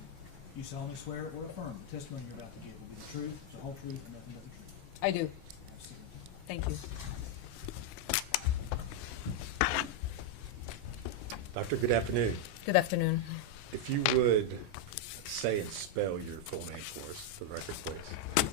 You solemnly swear or affirm the testimony you're about to give will be the truth, the whole truth, and nothing but the truth. I do. Absolutely. Thank you. Doctor, good afternoon. Good afternoon. If you would say and spell your full name for us, for the record, please.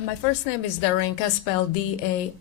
My first name is Darenka, spelled Darinka,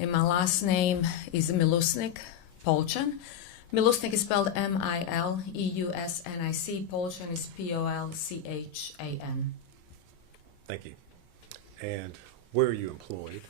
and my last name is Milosnik Polchan. Milosnik is spelled Mileusnic. Polchan is Polchan. Thank you. And where are you employed?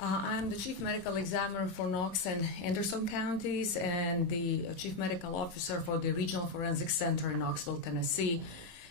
I'm the Chief Medical Examiner for Knox and Anderson counties and the Chief Medical Officer for the Regional Forensic Center in Knoxville, Tennessee,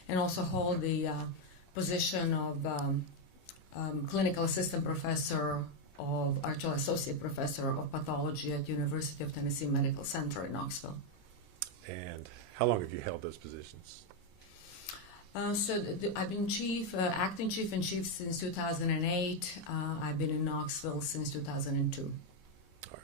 and also hold the position of Clinical Assistant Professor actually Associate Professor of Pathology at University of Tennessee Medical Center in Knoxville. And how long have you held those positions? I've been acting chief and chief since 2008. I've been in Knoxville since 2002. All right.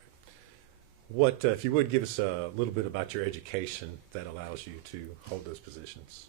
What, if you would, give us a little bit about your education that allows you to hold those positions?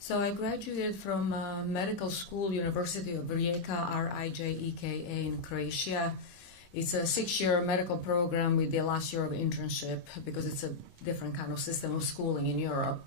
So I graduated from medical school, University of Rijeka, Rijeka in Croatia. It's a 6-year medical program with the last year of internship because it's a different kind of system of schooling in Europe.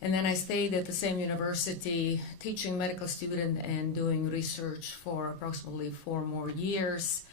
And then I stayed at the same university teaching medical students and doing research for approximately 4 more years.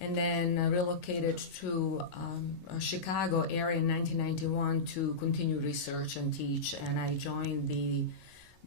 And then relocated to Chicago area in 1991 to continue research and teach. And I joined the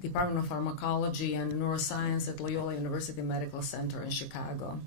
Department of Pharmacology and Neuroscience at Loyola University Medical Center in Chicago.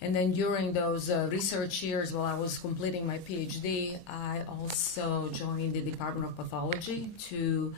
And then during those research years, while I was completing my PhD, I also joined the Department of Pathology to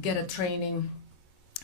get a training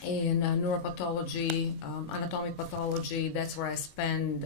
in neuropathology, anatomic pathology. That's where I spent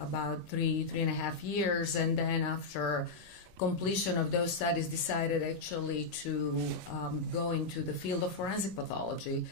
about 3.5 years. And then after completion of those studies, decided actually to go into the field of forensic pathology.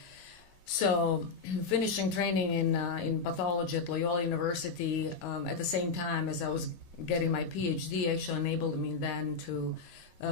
So finishing training in pathology at Loyola University at the same time as I was getting my PhD actually enabled me then to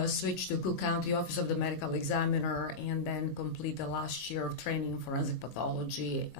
switch to Cook County Office of the Medical Examiner and then complete the last year of training in forensic pathology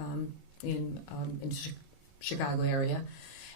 in Chicago area.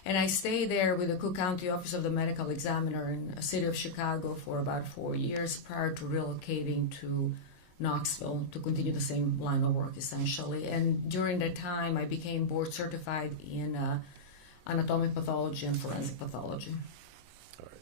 And I stayed there with the Cook County Office of the Medical Examiner in the city of Chicago for about 4 years prior to relocating to Knoxville to continue the same line of work essentially. And during that time I became board certified in anatomic pathology and forensic pathology. All right.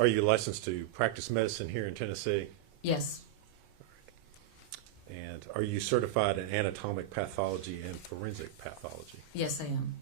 Are you licensed to practice medicine here in Tennessee? Yes. All right. And are you certified in anatomic pathology and forensic pathology? Yes, I am.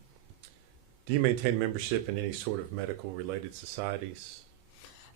Do you maintain membership in any sort of medical related societies?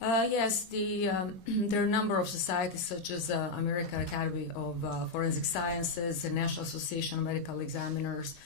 Yes, there are a number of societies such as American Academy of Forensic Sciences, the National Association of Medical Examiners,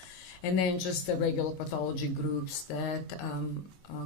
and then just the regular pathology groups that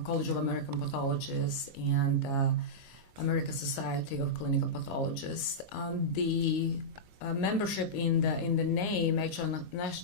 College of American Pathologists and American Society of Clinical Pathologists. The membership in the name, actually,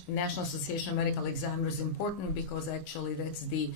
National Association of Medical Examiners is important because actually that's the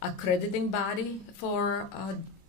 accrediting body for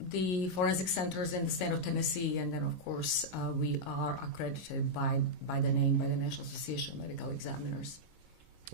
the forensic centers in the state of Tennessee, and then of course we are accredited by the name, by the National Association of Medical Examiners.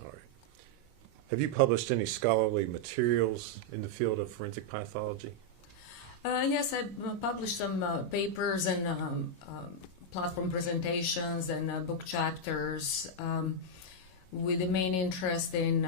All right. Have you published any scholarly materials in the field of forensic pathology? Yes, I've published some papers and platform presentations and book chapters with the main interest in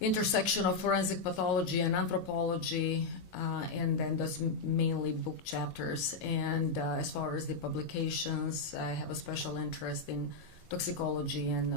intersection of forensic pathology and anthropology, and then those mainly book chapters. And as far as the publications, I have a special interest in toxicology and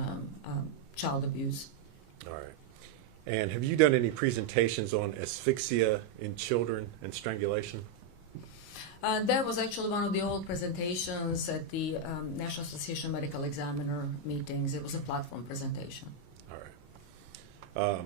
child abuse. All right. And have you done any presentations on asphyxia in children and strangulation? That was actually one of the old presentations at the National Association of Medical Examiner meetings. It was a platform presentation. All right.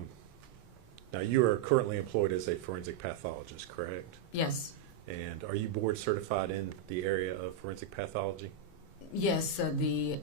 Now, you are currently employed as a forensic pathologist, correct? Yes. And are you board certified in the area of forensic pathology? Yes, the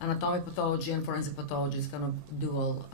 anatomic pathology and forensic pathology is kind of dual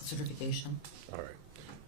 certification. All right.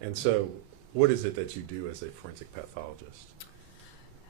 And so, what is it that you do as a forensic pathologist?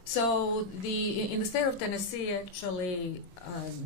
So in the state of Tennessee, actually,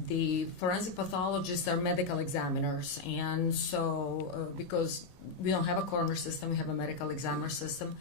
the forensic pathologists are medical examiners, and so because we don't have a coroner system, we have a medical examiner system.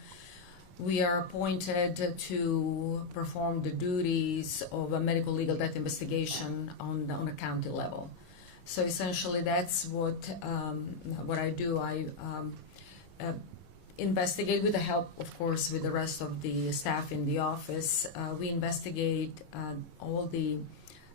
We are appointed to perform the duties of a medical legal death investigation on a county level. So essentially, that's what I do. I investigate with the help, of course, with the rest of the staff in the office. We investigate all the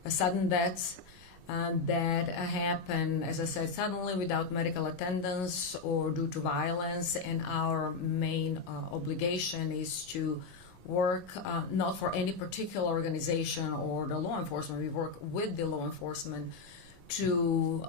sudden deaths that happen, as I said, suddenly without medical attendance or due to violence. And our main obligation is to work not for any particular organization or the law enforcement. We work with the law enforcement to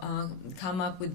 come up with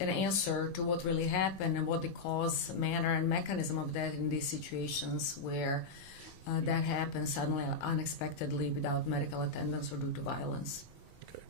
an answer to what really happened and what the cause, manner, and mechanism of that in these situations where that happens suddenly, unexpectedly, without medical attendance or due to violence. Okay.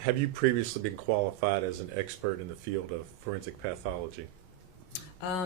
Have you previously been qualified as an expert in the field of forensic pathology?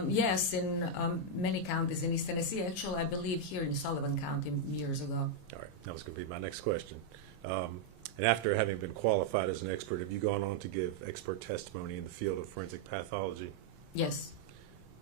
Yes, in many counties in East Tennessee. Actually, I believe here in Sullivan County years ago. All right, that was going to be my next question. And after having been qualified as an expert, have you gone on to give expert testimony in the field of forensic pathology? Yes.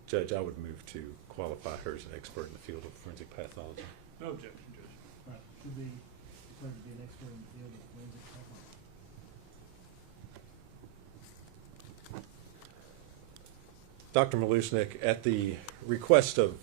Judge, I would move to qualify her as an expert in the field of forensic pathology. No objection, Judge. Right, should be declared to be an expert in the field of forensic pathology. Dr. Malusnik, at the request of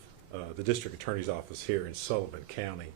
the District Attorney's Office here in Sullivan County,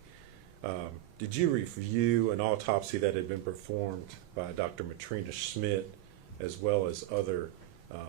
did you review an autopsy that had been performed by Dr. Matrina Schmidt, as well as other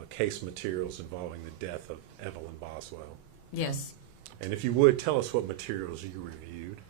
case materials involving the death of Evelyn Boswell? Yes. And if you would, tell us what materials you reviewed.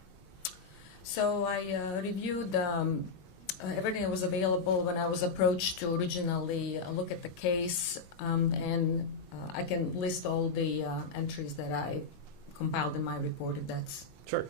So I reviewed everything that was available when I was approached to originally look at the case, and I can list all the entries that I compiled in my report, if that's sure.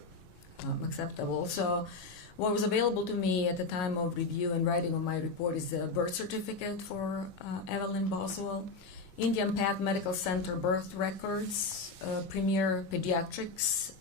Acceptable. So what was available to me at the time of review and writing of my report is a birth certificate for Evelyn Boswell, Indian Path Medical Center birth records, Premier Pediatrics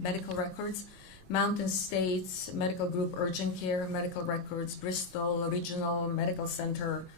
medical records, Mountain States Medical Group Urgent Care medical records, Bristol Regional Medical Center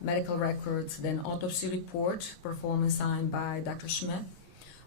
medical records, then autopsy report performed and signed by Dr. Schmidt,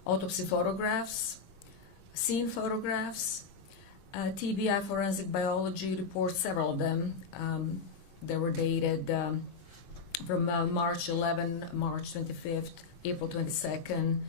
autopsy photographs, scene photographs, TBI forensic biology reports, several of them. They were dated from March 11, March 25th, April 22nd,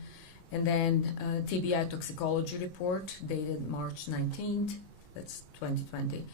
and then TBI toxicology report dated March 19th, that's 2020.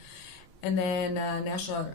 And then National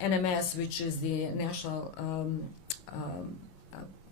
NMS, which is the National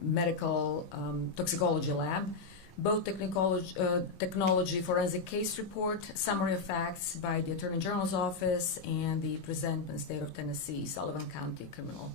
Medical Toxicology Lab, both technology forensic case report, summary of facts by the Attorney General's Office, and the presentment State of Tennessee, Sullivan County Criminal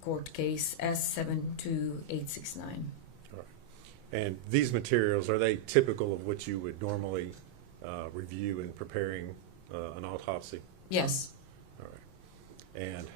Court case S72869. All right. And these materials, are they typical of what you would normally review in preparing an autopsy? Yes. All right. And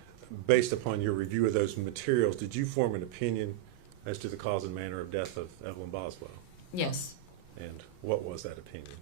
based upon your review of those materials, did you form an opinion as to the cause and manner of death of Evelyn Boswell? Yes. And what was that opinion?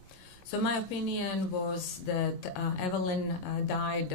So my opinion was that Evelyn died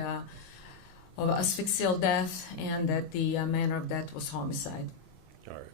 of asphyxial death, and that the manner of death was homicide. All right.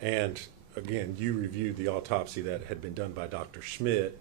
And again, you reviewed the autopsy that had been done by Dr. Schmidt.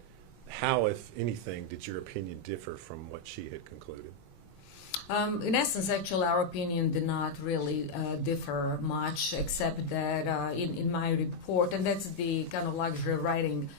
How, if anything, did your opinion differ from what she had concluded? In essence, actually, our opinion did not really differ much, except that in my report, and that's the kind of luxury of writing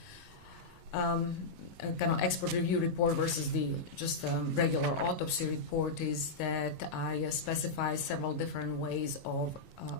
kind of expert review report versus the just regular autopsy report, is that I specify several different ways of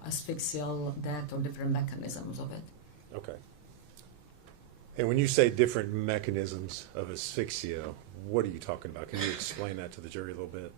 asphyxial death or different mechanisms of it. Okay. And when you say different mechanisms of asphyxia, what are you talking about? Can you explain that to the jury a little bit?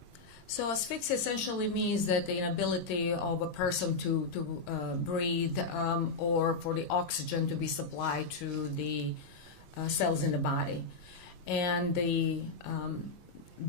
So asphyxia essentially means that the inability of a person to breathe or for the oxygen to be supplied to the cells in the body. And the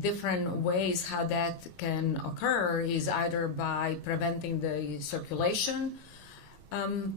different ways how that can occur is either by preventing the circulation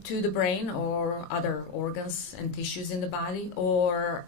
to the brain or other organs and tissues in the body, or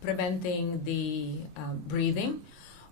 preventing the breathing,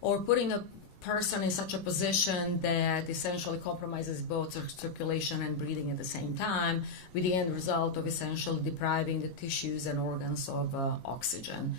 or putting a person in such a position that essentially compromises both circulation and breathing at the same time, with the end result of essentially depriving the tissues and organs of oxygen.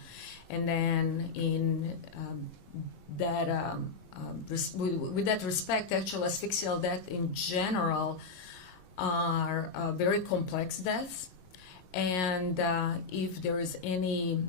And then in with that respect, actual asphyxial death in general are very complex deaths, and if there is any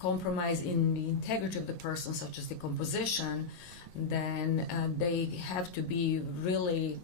compromise in the integrity of the person, such as decomposition, then they have to be really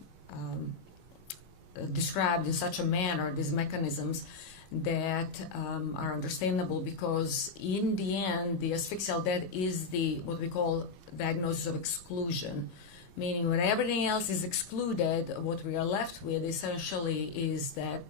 described in such a manner, these mechanisms, that are understandable, because in the end, the asphyxial death is what we call diagnosis of exclusion, meaning when everything else is excluded, what we are left with essentially is that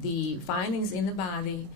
the findings in the body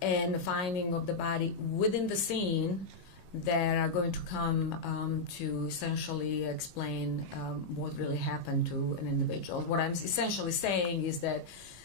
and the finding of the body within the scene that are going to come to essentially explain what really happened to an individual. What I'm essentially saying is that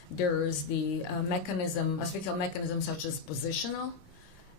there's the asphyxial mechanism such as positional,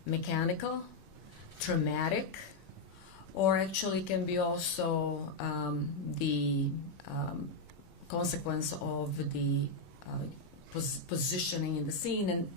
mechanical, traumatic, or actually can be also the consequence of the positioning in the scene, and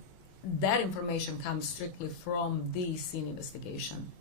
that information comes strictly from the scene investigation.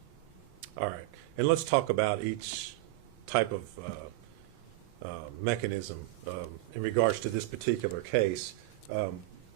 All right, and let's talk about each type of mechanism in regards to this particular case.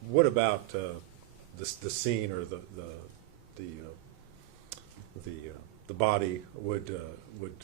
What about the scene or the body would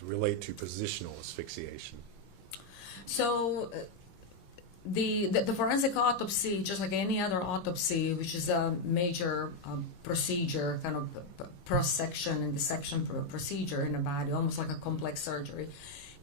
relate to positional asphyxiation? So the forensic autopsy, just like any other autopsy, which is a major procedure, kind of cross-section and dissection procedure in the body, almost like a complex surgery,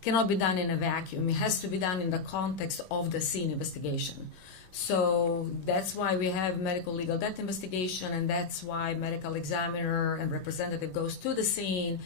cannot be done in a vacuum. It has to be done in the context of the scene investigation. So that's why we have medical legal death investigation, and that's why medical examiner and representative goes to the scene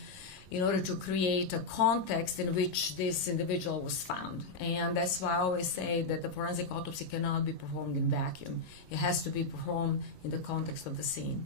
in order to create a context in which this individual was found. And that's why I always say that the forensic autopsy cannot be performed in vacuum. It has to be performed in the context of the scene.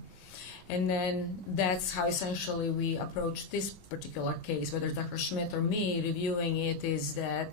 And then that's how essentially we approach this particular case, whether it's Dr. Schmidt or me reviewing it, is that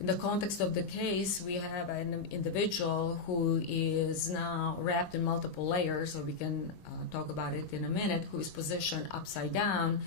in the context of the case, we have an individual who is now wrapped in multiple layers, so we can talk about it in a minute, who is positioned upside down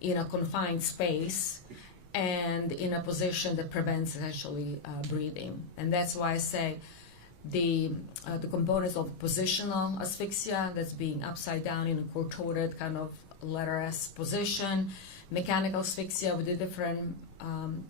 in a confined space and in a position that prevents essentially breathing. And that's why I say the components of positional asphyxia, that's being upside down in a contorted kind of letter S position, mechanical asphyxia with the different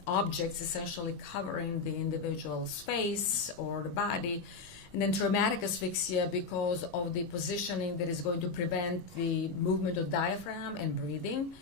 objects essentially covering the individual's face or the body, and then traumatic asphyxia because of the positioning that is going to prevent the movement of diaphragm and breathing.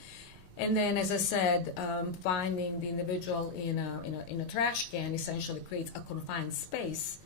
And then, as I said, finding the individual in a trash can essentially creates a confined space,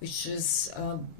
which is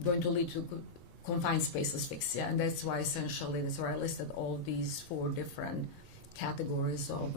going to lead to confined space asphyxia. And that's why essentially, that's where I listed all these 4 different categories of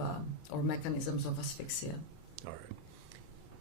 or mechanisms of asphyxia. All right.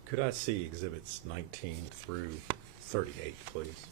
Could I see exhibits 19 through 38, please?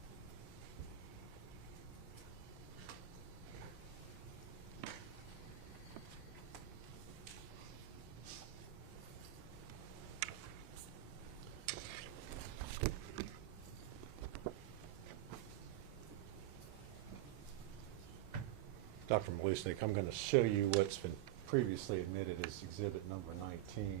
Dr. Malusnik, I'm going to show you what's been previously admitted as exhibit number 19.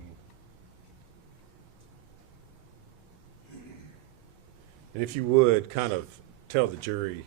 And if you would, kind of tell the jury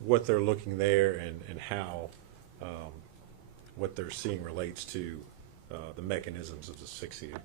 what they're looking there and how what they're seeing relates to the mechanisms of asphyxia.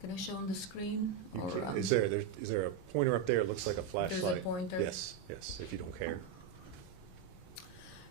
Can I show on the screen? Or, Is there a pointer up there? It looks like a flashlight. There's a pointer? Yes, if you don't care.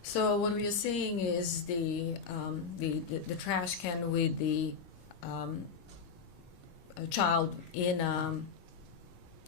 So what we are seeing is the trash can with the child in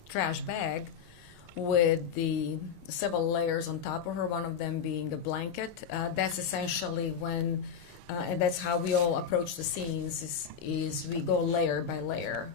trash bag with the several layers on top of her, one of them being a blanket. That's essentially when, and that's how we all approach the scenes, is we go layer by layer,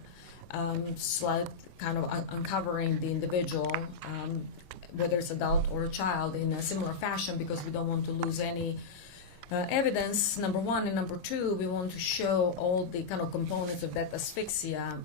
slight kind of uncovering the individual, whether it's adult or a child, in a similar fashion, because we don't want to lose any evidence, number one, and number two, we want to show all the kind of components of that asphyxia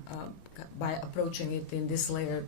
by approaching it in this layered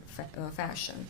fashion.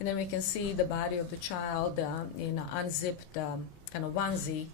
And then we can see the body of the child in an unzipped kind of onesie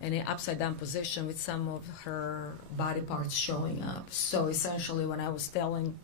in an upside down position with some of her body parts showing up. So essentially, when I was telling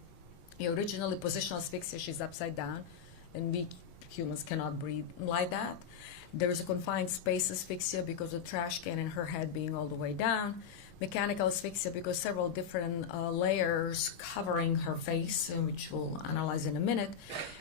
you originally positional asphyxia, she's upside down, and we humans cannot breathe like that. There is a confined space asphyxia because of the trash can and her head being all the way down. Mechanical asphyxia because several different layers covering her face, which we'll analyze in a minute.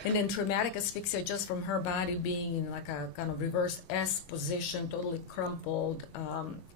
And then traumatic asphyxia just from her body being in like a kind of reverse S position, totally crumpled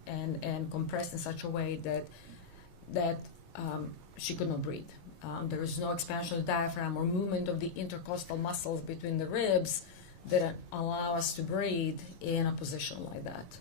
and compressed in such a way that she could not breathe. There is no expansion of the diaphragm or movement of the intercostal muscles between the ribs that allow us to breathe in a position like that.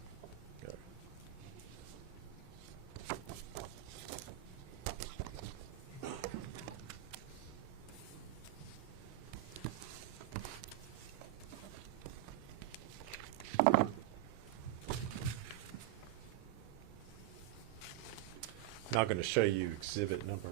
Now I'm going to show you exhibit number,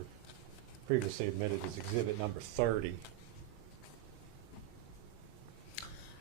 previously admitted as exhibit number 30.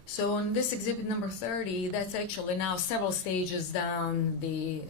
So on this exhibit number 30, that's actually now several stages down the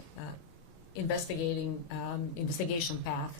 investigation path.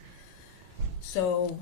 So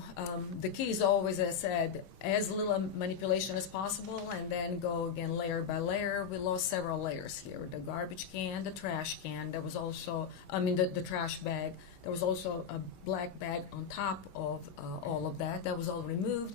the key is always, as I said, as little manipulation as possible, and then go again layer by layer. We lost several layers here. The garbage can, the trash can, there was also, the trash bag. There was also a black bag on top of all of that. That was all removed.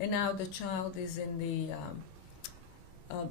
And now the child is in the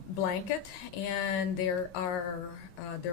blanket, and there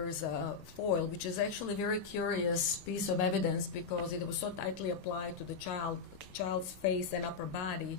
is a foil, which is actually a very curious piece of evidence because it was so tightly applied to the child's face and upper body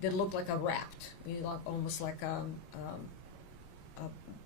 that looked like a wrapped, almost like a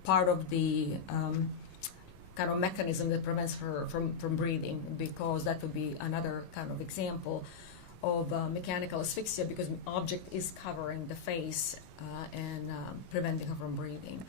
part of the kind of mechanism that prevents her from breathing, because that would be another kind of example of mechanical asphyxia because the object is covering the face and preventing her from breathing.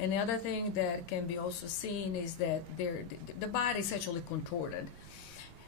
And the other thing that can be also seen is that the body is actually contorted,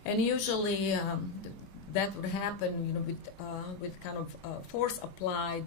and usually that would happen, with kind of force applied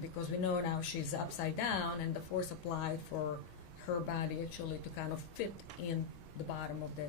because we know now she's upside down, and the force applied for her body actually to kind of fit in the bottom of the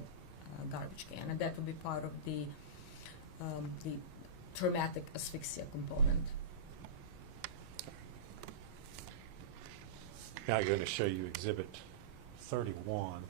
garbage can, and that would be part of the traumatic asphyxia component. Now I'm going to show you exhibit 31.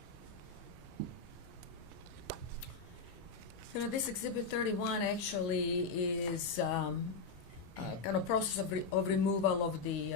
This exhibit 31 actually is kind of process of removal of the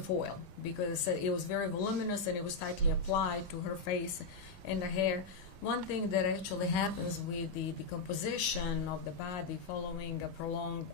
foil, because it was very voluminous and it was tightly applied to her face and her hair. One thing that actually happens with the decomposition of the body following a prolonged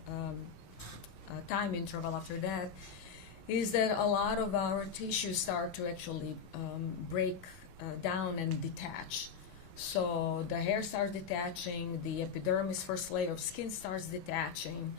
time interval after that is that a lot of our tissues start to actually break down and detach. So the hair starts detaching, the epidermis, first layer of skin, starts detaching.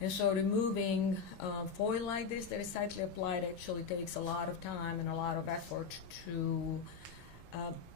And so removing foil like this that is tightly applied actually takes a lot of time and a lot of effort to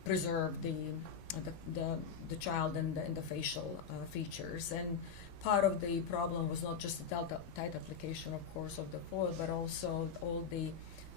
preserve the child and the facial features. And part of the problem was not just the tight application, of course, of the foil, but also all the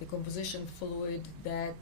composition fluid that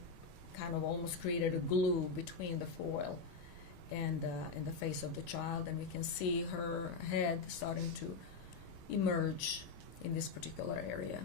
kind of almost created a glue between the foil and the face of the child. And we can see her head starting to emerge in this particular area.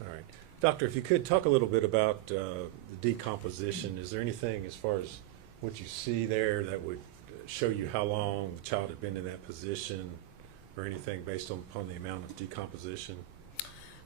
All right. Doctor, if you could talk a little bit about the decomposition. Is there anything as far as what you see there that would show you how long the child had been in that position, or anything based upon the amount of decomposition?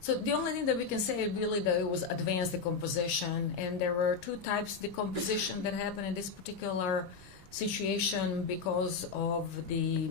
So the only thing that we can say really that it was advanced decomposition, and there were two types of decomposition that happened in this particular situation because of the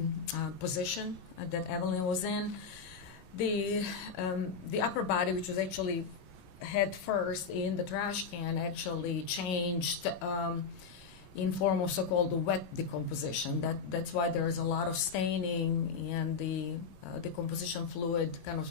position that Evelyn was in. The upper body, which was actually head first in the trash can, actually changed in form of so-called wet decomposition. That's why there is a lot of staining and the decomposition fluid kind of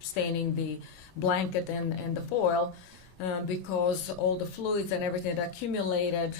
staining the blanket and the foil, because all the fluids and everything that accumulated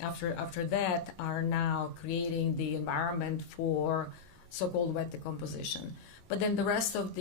after that are now creating the environment for so-called wet decomposition. But then the rest of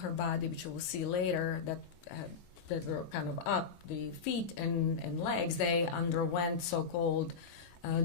her body, which we'll see later, that were kind of up, the feet and legs, they underwent so-called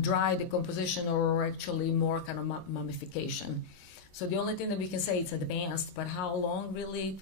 dry decomposition, or actually more kind of mummification. So the only thing that we can say it's advanced, but how long really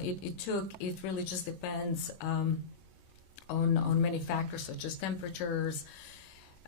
it took, it really just depends on many factors such as temperatures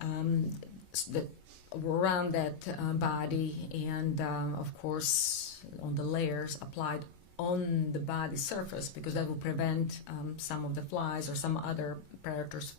that were around that body, and of course on the layers applied on the body surface, because that will prevent some of the flies or some other predators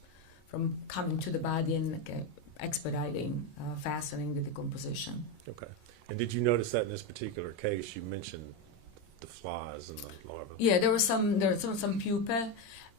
from coming to the body and expediting, fastening the decomposition. Okay. And did you notice that in this particular case? You mentioned the flies and the larvae. Yeah, there were some pupae,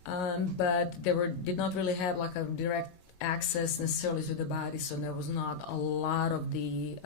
but did not really have like a direct access necessarily to the body, so there was not a lot of the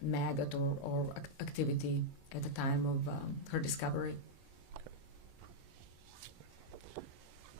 maggot or activity at the time of her discovery.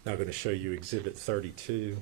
Now I'm going to show you Exhibit 32.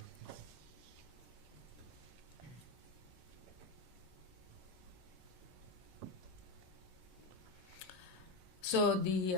So the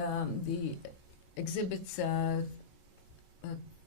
exhibits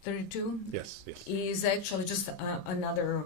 32 yes. is actually just another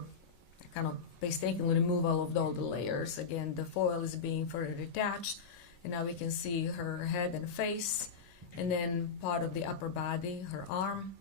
kind of painstakingly removal of all the layers. Again, the foil is being further detached, and now we can see her head and face, and then part of the upper body, her arm,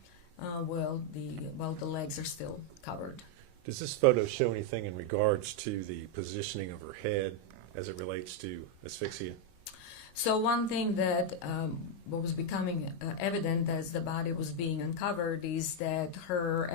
while the legs are still covered. Does this photo show anything in regards to the positioning of her head as it relates to asphyxia? So one thing that was becoming evident as the body was being uncovered is that her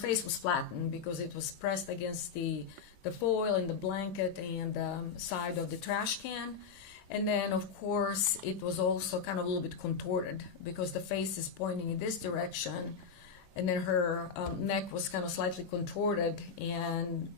face was flattened because it was pressed against the foil and the blanket and side of the trash can. And then, of course, it was also kind of a little bit contorted because the face is pointing in this direction, and then her neck was kind of slightly contorted, and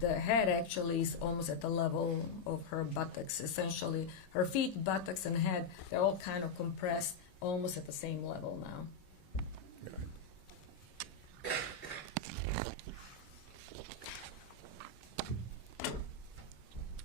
the head actually is almost at the level of her buttocks. Essentially, her feet, buttocks, and head, they're all kind of compressed almost at the same level now.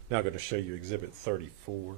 Now I'm going to show you Exhibit 34.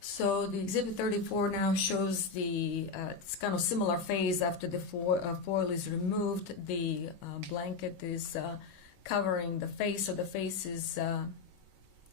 So the Exhibit 34 now shows it's kind of similar phase after the foil is removed. The blanket is covering the face, so the face is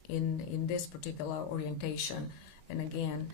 in this particular orientation. And again,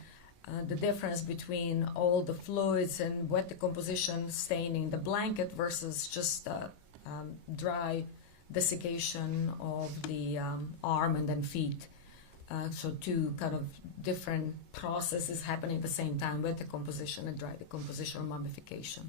the difference between all the fluids and wet decomposition staining the blanket versus just dry desiccation of the arm and then feet. So two kind of different processes happening at the same time, wet decomposition and dry decomposition or mummification.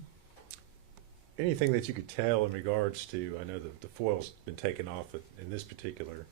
Anything that you could tell in regards to, I know the foil's been taken off in this particular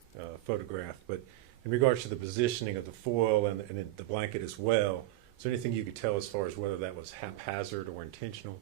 photograph, but in regards to the positioning of the foil and the blanket as well, is there anything you could tell as far as whether that was haphazard or intentional?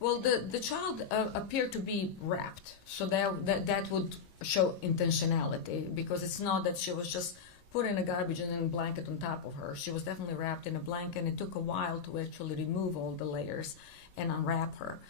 Well, the child appeared to be wrapped, so that would show intentionality, because it's not that she was just put in a garbage and then a blanket on top of her. She was definitely wrapped in a blanket, and it took a while to actually remove all the layers and unwrap her.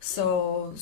So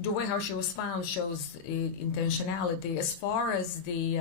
the way how she was found shows intentionality. As far as the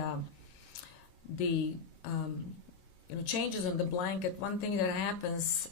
changes on the blanket, one thing that happens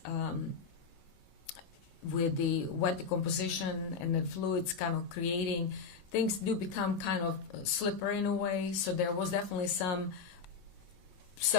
with the wet decomposition and the fluids kind of creating, things do become kind of slippery in a way. So there was definitely some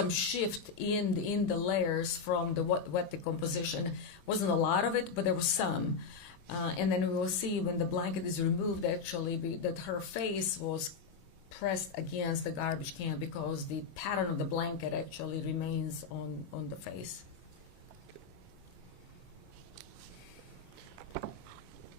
shift in the layers from the wet decomposition. Wasn't a lot of it, but there was some. And then we will see when the blanket is removed, actually, that her face was pressed against the garbage can because the pattern of the blanket actually remains on the face.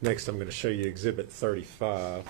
Next, I'm going to show you Exhibit 35.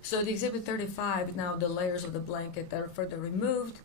So the Exhibit 35, now the layers of the blanket are further removed.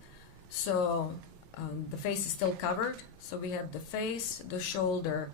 So the face is still covered. So we have the face, the shoulder,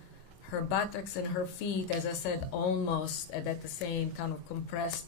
her buttocks and her feet, as I said, almost at the same kind of compressed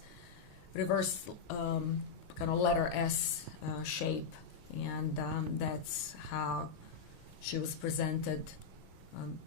reverse kind of letter S shape. And that's how she was presented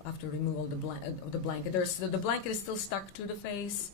after removal of the blanket. The blanket is still stuck to the face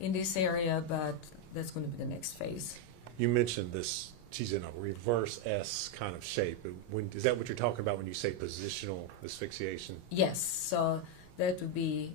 in this area, but that's going to be the next phase. You mentioned this, she's in a reverse S kind of shape. Is that what you're talking about when you say positional asphyxiation? Yes, so that would be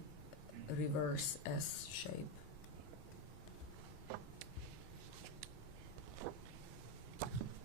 a reverse S shape.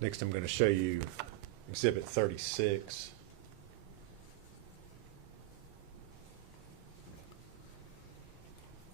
Next, I'm going to show you Exhibit 36.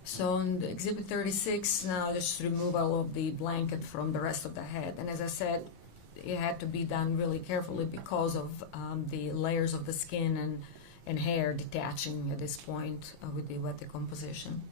So on the Exhibit 36, now just removal of the blanket from the rest of the head. And as I said, it had to be done really carefully because of the layers of the skin and hair detaching at this point with the wet decomposition.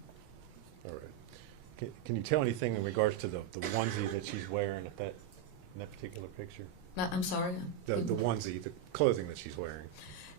All right. Can you tell anything in regards to the onesie that she's wearing in that particular picture? I'm sorry? The onesie, the clothing that she's wearing.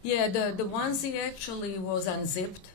Yeah, the onesie actually was unzipped.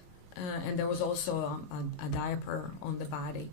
And there was also a diaper on the body.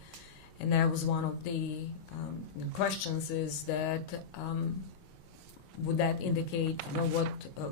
And that was one of the questions, is that would that indicate what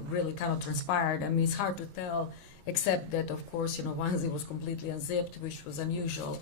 really kind of transpired? I mean, it's hard to tell, except that, of course, onesie was completely unzipped, which was unusual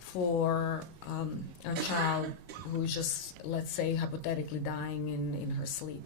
for a child who's just, let's say, hypothetically dying in her sleep.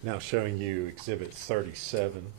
Now showing you Exhibit 37.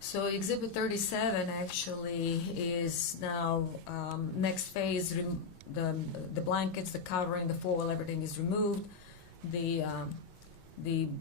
So Exhibit 37 actually is now next phase. The blankets, the covering, the foil, everything is removed. The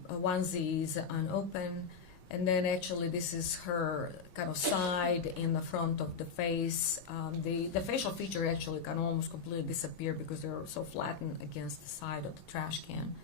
onesie is unopened. And then actually this is her kind of side in the front of the face. The facial feature actually can almost completely disappear because they're so flattened against the side of the trash can.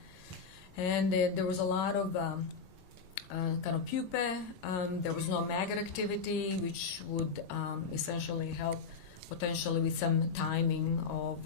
And there was a lot of kind of pupae. There was no maggot activity, which would essentially help potentially with some timing of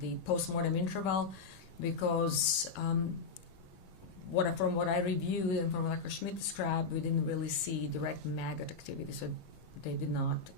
the postmortem interval, because from what I reviewed and from what Dr. Schmidt described, we didn't really see direct maggot activity, so they did not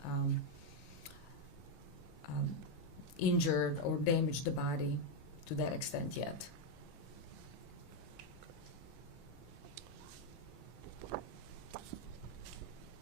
injure or damage the body to that extent yet.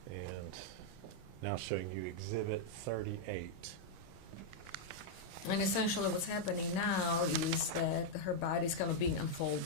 And now showing you Exhibit 38. And essentially what's happening now is that her body is kind of being unfolded.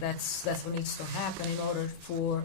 That's what needs to happen in order for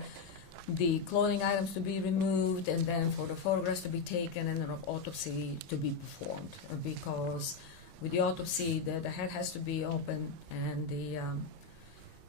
the clothing items to be removed, and then for the photographs to be taken and an autopsy to be performed. Because with the autopsy, the head has to be open and the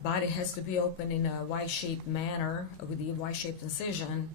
body has to be open in a Y-shaped manner with the Y-shaped incision.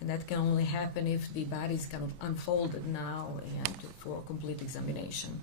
And that can only happen if the body is kind of unfolded now and for complete examination.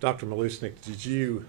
Dr. Malusnik, did you,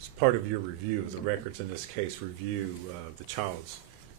as part of your review of the records in this case, review the child's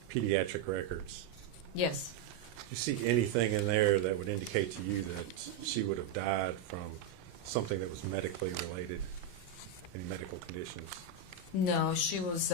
pediatric records? Yes. Do you see anything in there that would indicate to you that she would have died from something that was medically related, any medical conditions? No, she was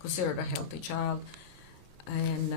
considered a healthy child, and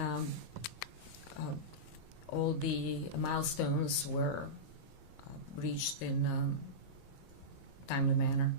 all the milestones were reached in timely manner.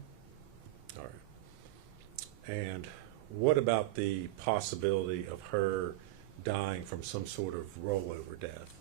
All right. And what about the possibility of her dying from some sort of rollover death?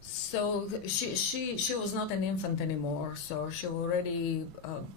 So she was not an infant anymore, so she would already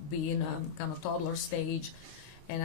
be in a kind of toddler stage, and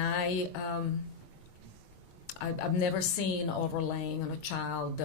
I've never seen overlaying on a child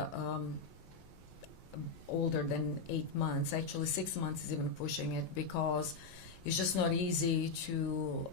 older than 8 months. Actually, 6 months is even pushing it, because it's just not easy to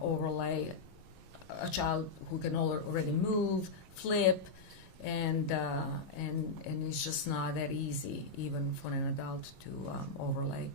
overlay a child who can already move, flip, and it's just not that easy, even for an adult, to overlay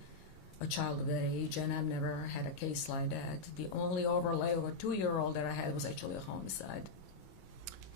a child of that age. And I've never had a case like that. The only overlay of a 2-year-old that I had was actually a homicide.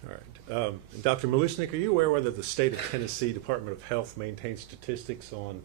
All right. Dr. Malushnik, are you aware whether the state of Tennessee Department of Health maintains statistics on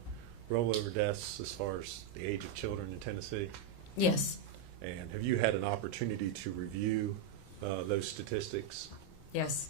rollover deaths as far as the age of children in Tennessee? Yes. And have you had an opportunity to review those statistics? Yes.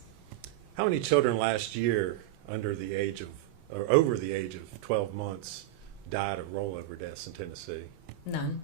How many children last year under the age of, or over the age of 12 months died of rollover deaths in Tennessee? None.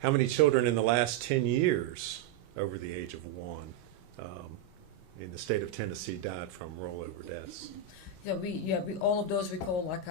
How many children in the last 10 years over the age of 1 in the state of Tennessee died from rollover deaths? Yeah, we all of those we call like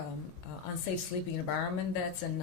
unsafe sleeping environment deaths, and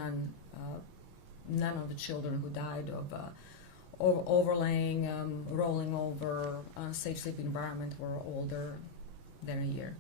none of the children who died of overlaying, rolling over, unsafe sleeping environment were older than a year.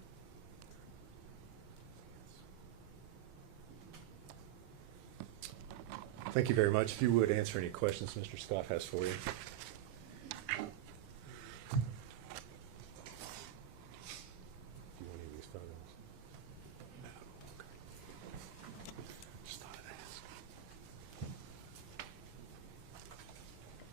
Thank you very much. If you would answer any questions Mr. Scott has for you.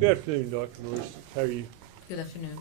Good afternoon, Dr. Lewis. How are you? Good afternoon.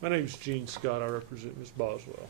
My name is Gene Scott. I represent Ms. Boswell.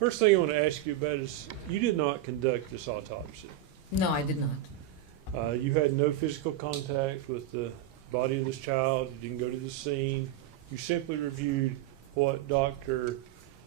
First thing I want to ask you about is you did not conduct this autopsy. No, I did not. You had no physical contact with the body of this child. You didn't go to the scene. You simply reviewed what Dr.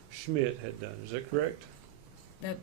Schmidt had done. Is that correct?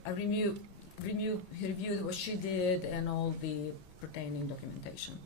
I reviewed what she did and all the pertaining documentation.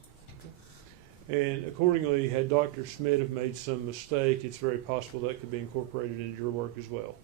And accordingly, had Dr. Schmidt have made some mistake, it's very possible that could be incorporated into your work as well.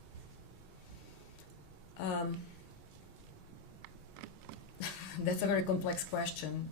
That's a very complex question.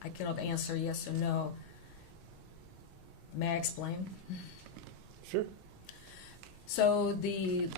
I cannot answer yes or no. May I explain? Sure. So the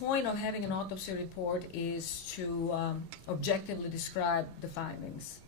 point of having an autopsy report is to objectively describe the findings.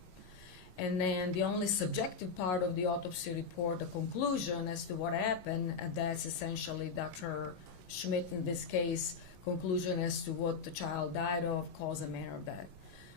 And then the only subjective part of the autopsy report, the conclusion as to what happened, that's essentially Dr. Schmidt, in this case, conclusion as to what the child died of, cause and manner of death.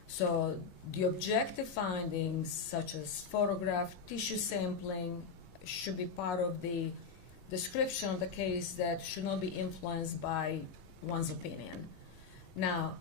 So the objective findings, such as photograph, tissue sampling, should be part of the description of the case that should not be influenced by one's opinion. Now,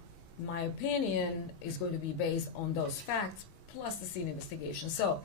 my opinion is going to be based on those facts plus the scene investigation. So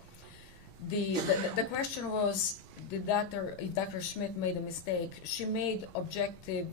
the question was, if Dr. Schmidt made a mistake, she made objective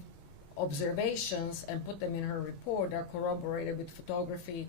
observations and put them in her report that are corroborated with photography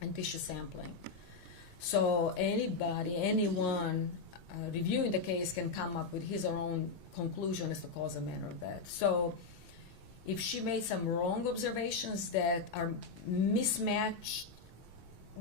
and tissue sampling. So anyone reviewing the case can come up with his or her own conclusion as to cause and manner of death. So if she made some wrong observations that are mismatched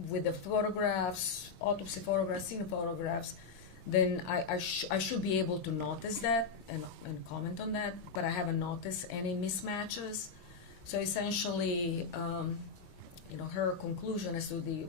with the photographs, autopsy photographs, scene photographs, then I should be able to notice that and comment on that, but I haven't noticed any mismatches. So essentially, her conclusion as to the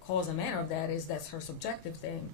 cause and manner of that is that's her subjective thing.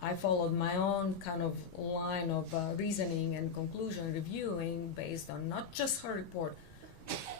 I followed my own kind of line of reasoning and conclusion reviewing based on not just her report,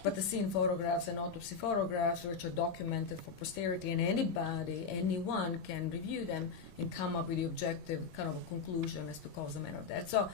but the scene photographs and autopsy photographs, which are documented for posterity, and anyone can review them and come up with the objective kind of a conclusion as to cause and manner of death. So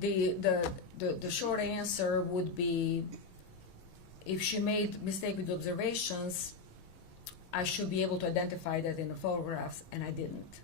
the short answer would be, if she made mistake with observations, I should be able to identify that in the photographs, and I didn't.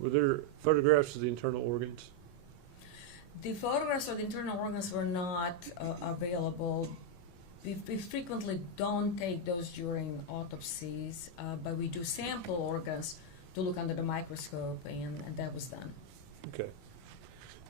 Were there photographs of the internal organs? The photographs of the internal organs were not available. We frequently don't take those during autopsies, but we do sample organs to look under the microscope, and that was done. Okay.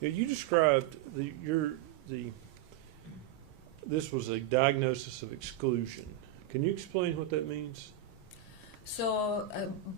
Now, you described this was a diagnosis of exclusion. Can you explain what that means? So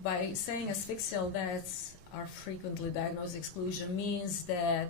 by saying asphyxial deaths are frequently diagnosed exclusion means that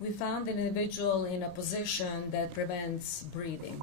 we found an individual in a position that prevents breathing,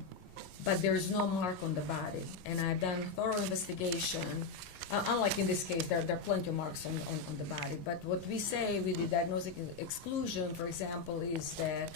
but there is no mark on the body. And I've done thorough investigation. Unlike in this case, there are plenty of marks on the body. But what we say with the diagnostic exclusion, for example, is that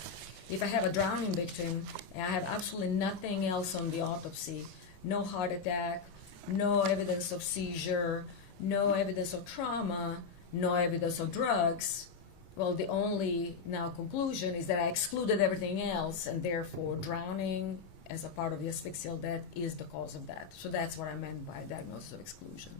if I have a drowning victim and I have absolutely nothing else on the autopsy, no heart attack, no evidence of seizure, no evidence of trauma, no evidence of drugs, well, the only now conclusion is that I excluded everything else, and therefore drowning as a part of the asphyxial death is the cause of that. So that's what I meant by diagnosis of exclusion.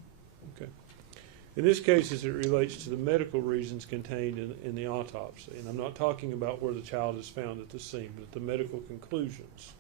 Okay. In this case, as it relates to the medical reasons contained in the autopsy, and I'm not talking about where the child is found at the scene, but the medical conclusions,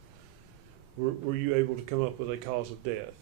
were you able to come up with a cause of death?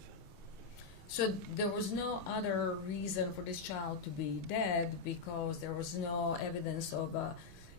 So there was no other reason for this child to be dead because there was no evidence of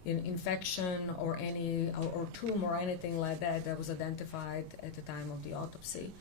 infection or any or tumor or anything like that was identified at the time of the autopsy.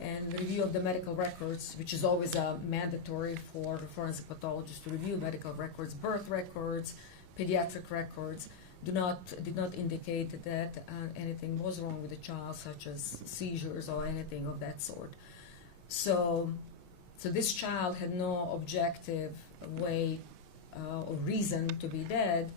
And review of the medical records, which is always mandatory for forensic pathologists to review medical records, birth records, pediatric records, did not indicate that anything was wrong with the child, such as seizures or anything of that sort. So this child had no objective way or reason to be dead.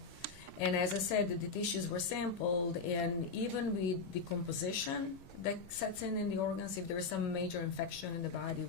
And as I said, the tissues were sampled, and even with decomposition that sets in the organs, if there is some major infection in the body,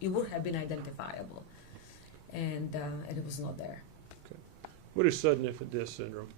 it would have been identifiable, and it was not there. Okay. What is sudden infant death syndrome?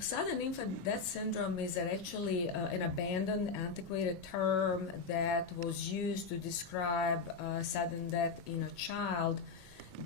Sudden infant death syndrome is actually an abandoned, antiquated term that was used to describe sudden death in a child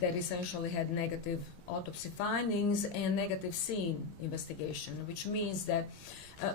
that essentially had negative autopsy findings and negative scene investigation, which means that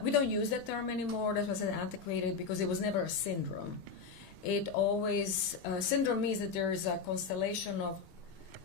we don't use that term anymore. That was antiquated because it was never a syndrome. It always, syndrome means that there is a constellation of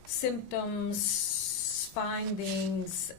symptoms, findings,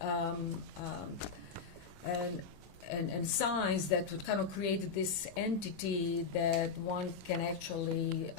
and signs that would kind of create this entity that one can actually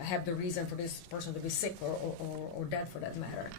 have the reason for this person to be sick or dead for that matter.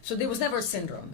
So there was never a syndrome.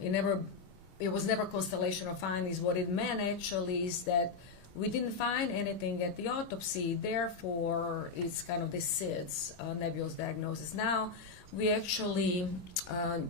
It was never a constellation of findings. What it meant actually is that we didn't find anything at the autopsy, therefore it's kind of this SIDS, nebulous diagnosis. Now we actually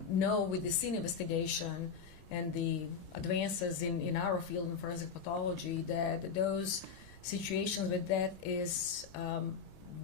know with the scene investigation and the advances in our field in forensic pathology that those situations with that is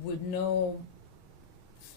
with no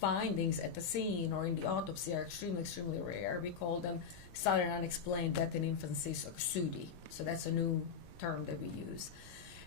findings at the scene or in the autopsy are extremely, extremely rare. We call them sudden unexplained death in infancy, so SUDI. So that's a new term that we use.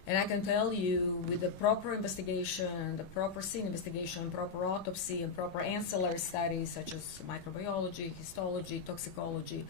And I can tell you with the proper investigation, the proper scene investigation, proper autopsy, and proper ancillary studies such as microbiology, histology, toxicology,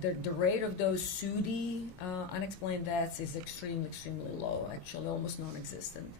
the rate of those SUDI unexplained deaths is extremely, extremely low, actually almost non-existent.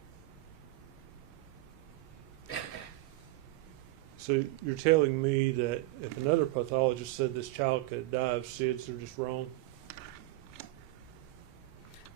So you're telling me that if another pathologist said this child could die of SIDS, they're just wrong?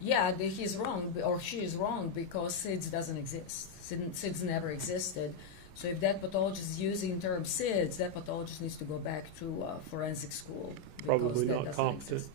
Yeah, he's wrong, or she is wrong, because SIDS doesn't exist. SIDS never existed. So if that pathologist is using the term SIDS, that pathologist needs to go back to forensic school. Probably not competent. Exist.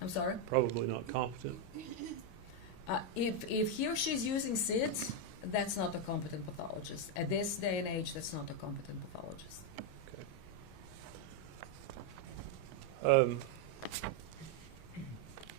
I'm sorry? Probably not competent. If he or she is using SIDS, that's not a competent pathologist. At this day and age, that's not a competent pathologist. Okay.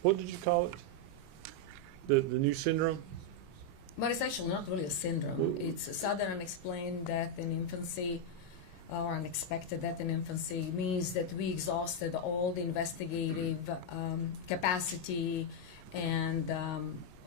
What did you call it? The new syndrome? But it's actually not really a syndrome. It's sudden unexplained death in infancy or unexpected death in infancy. Means that we exhausted all the investigative capacity and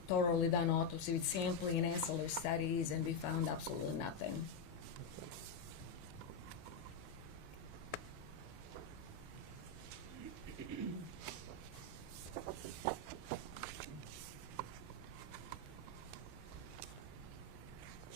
thoroughly done autopsy with sampling and ancillary studies, and we found absolutely nothing.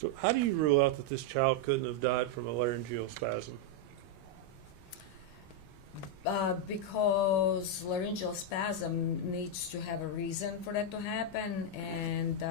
So how do you rule out that this child couldn't have died from a laryngeal spasm? Because laryngeal spasm needs to have a reason for that to happen, and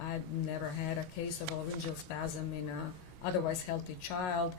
I've never had a case of a laryngeal spasm in a otherwise healthy child.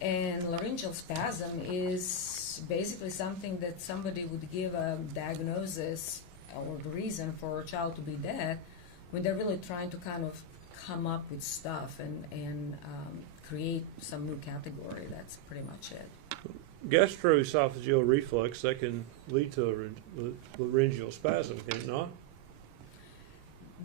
And laryngeal spasm is basically something that somebody would give a diagnosis or the reason for a child to be dead when they're really trying to kind of come up with stuff and create some new category. That's pretty much it. Gastroesophageal reflux, that can lead to a laryngeal spasm, can it not?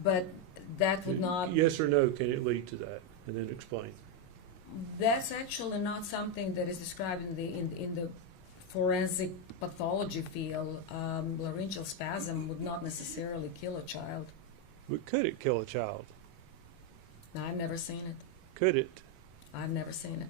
But that would not... Yes or no, can it lead to that? And then explain. That's actually not something that is described in the forensic pathology field. Laryngeal spasm would not necessarily kill a child. But could it kill a child? No, I've never seen it. Could it? I've never seen it.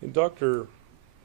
In Dr.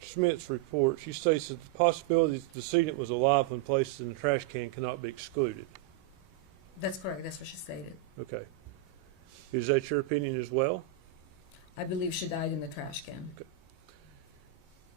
Schmidt's report, she states that the possibility that the decedent was alive when placed in the trash can cannot be excluded. That's correct. That's what she stated. Okay. Is that your opinion as well? I believe she died in the trash can. Okay.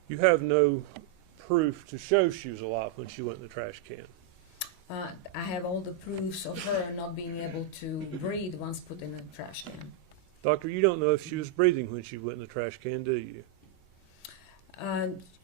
You have no proof to show she was alive when she went in the trash can. I have all the proofs of her not being able to breathe once put in a trash can. Doctor, you don't know if she was breathing when she went in the trash can, do you?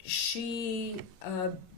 She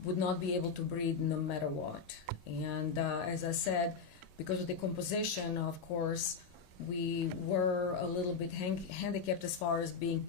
would not be able to breathe no matter what. And as I said, because of the composition, of course, we were a little bit handicapped as far as being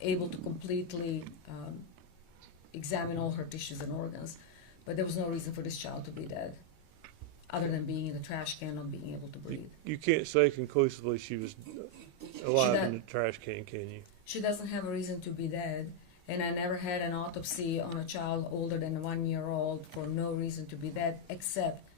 able to completely examine all her tissues and organs. But there was no reason for this child to be dead, other than being in the trash can, not being able to breathe. You can't say conclusively she was alive in the trash can you? She doesn't have a reason to be dead. And I never had an autopsy on a child older than 1 year old for no reason to be dead, except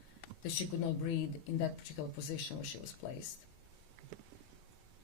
that she could not breathe in that particular position where she was placed.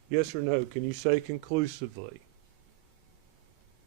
Yes or no, can you say conclusively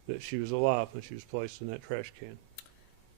that she was alive when she was placed in that trash can?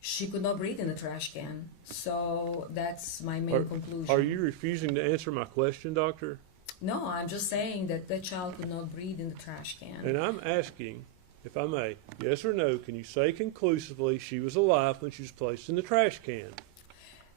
She could not breathe in the trash can, so that's my main conclusion. Are you refusing to answer my question, doctor? No, I'm just saying that that child could not breathe in the trash can. And I'm asking, if I may, yes or no, can you say conclusively she was alive when she was placed in the trash can?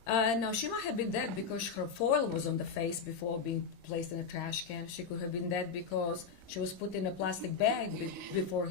No, she might have been dead because her foil was on the face before being placed in a trash can. She could have been dead because she was put in a plastic bag before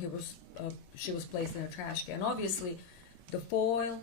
she was placed in a trash can. Obviously, the foil,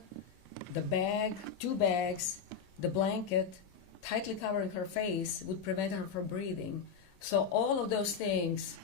the bag, 2 bags, the blanket, tightly covering her face would prevent her from breathing. So all of those things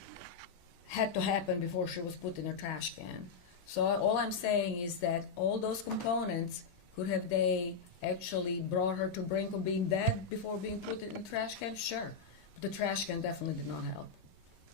had to happen before she was put in a trash can. So all I'm saying is that all those components, could have they actually brought her to brink of being dead before being put in a trash can? Sure. But the trash can definitely did not help.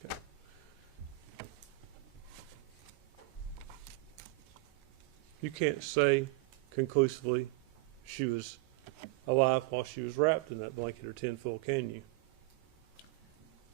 Okay. You can't say conclusively she was alive while she was wrapped in that blanket or tinfoil, can you?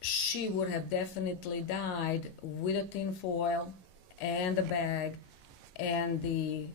She would have definitely died with a tin foil and the bag and the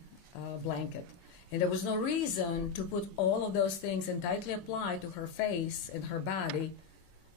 blanket. And there was no reason to put all of those things and tightly apply to her face and her body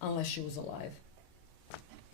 unless she was alive.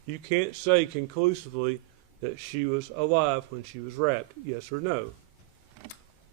You can't say conclusively that she was alive when she was wrapped, yes or no?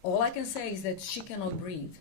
All I can say is that she cannot breathe.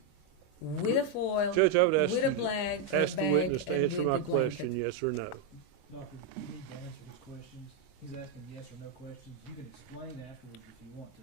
With a foil, Judge, I would ask with you a bag, to ask the witness to and answer with my the blanket. question, yes or no. Doctor, you need to answer his questions. He's asking yes or no questions. You can explain afterwards if you want to,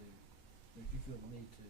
if you feel the need to.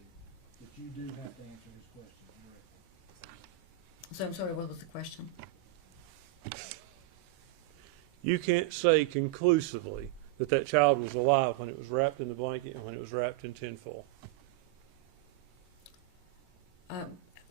But you do have to answer his questions directly. So I'm sorry, what was the question? You can't say conclusively that that child was alive when it was wrapped in the blanket and when it was wrapped in tinfoil.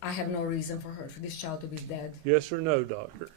I have no reason for this child to be dead. Yes or no, doctor?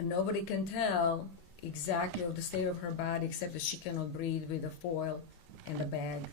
Nobody can tell exactly of the state of her body except that she cannot breathe with the foil and the bag.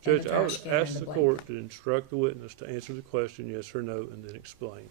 Judge, I would ask the court to instruct the witness to answer the question yes or no and then explain.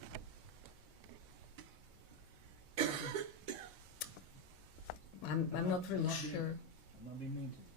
I'm not really sure. I'm not being mean to you.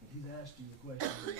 But he's asked you the question.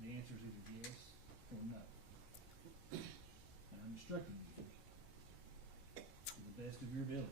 The answer is either yes or no. And I'm instructing you to the best of your ability.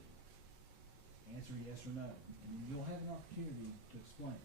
Answer yes or no, and then you'll have an opportunity to explain.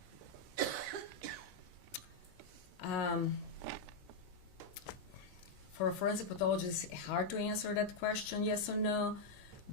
For a forensic pathologist, it's hard to answer that question, yes or no,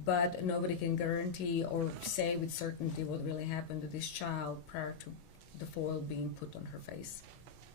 but nobody can guarantee or say with certainty what really happened to this child prior to the foil being put on her face.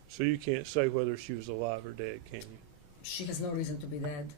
So you can't say whether she was alive or dead, can you? She has no reason to be dead,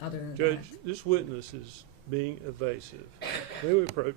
other than Judge, that. this witness is being evasive. May we approach?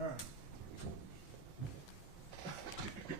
All right.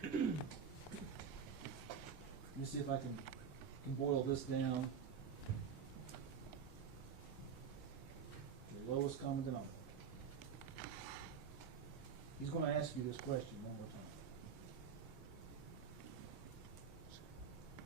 Let me see if I can boil this down to the lowest common denominator. He's going to ask you this question one more time.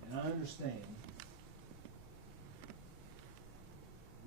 And I understand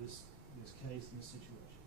this case and this situation.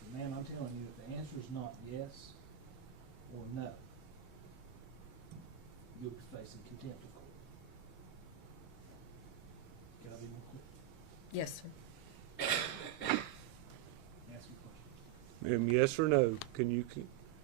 But ma'am, I'm telling you, if the answer is not yes or no, you'll be facing contempt of court. Can I be more clear? Yes, sir. Ask your question. Ma'am, yes or no, can you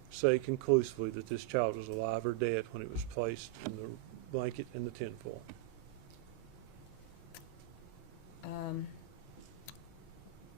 say conclusively that this child was alive or dead when it was placed in the blanket and the tinfoil?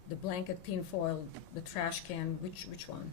The blanket, tinfoil, the trash can, which one?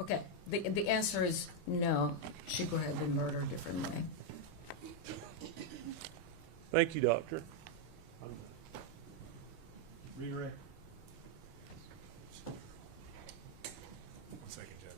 Okay, the answer is no. She could have been murdered a different way. Thank you, doctor. Redirect. One second, Judge.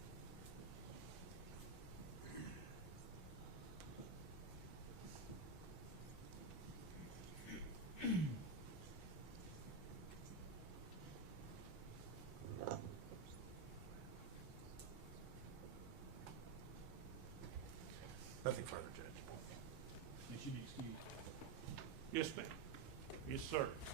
Nothing further, Judge. You should be excused. Yes, ma'am. Yes, sir.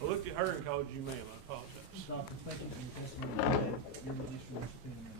I looked at her and called you ma'am. I apologize. Doctor, thank you for your testimony today. You're released from this opinion.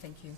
Thank you.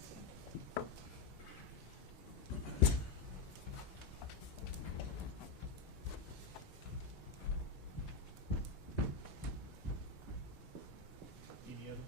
Any other?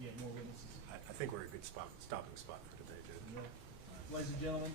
Yeah, more witnesses. I think we're a good stopping spot for today, Judge. Yeah. Ladies and gentlemen,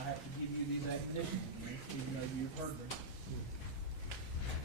I have to give you these admonitions, even though you've heard them.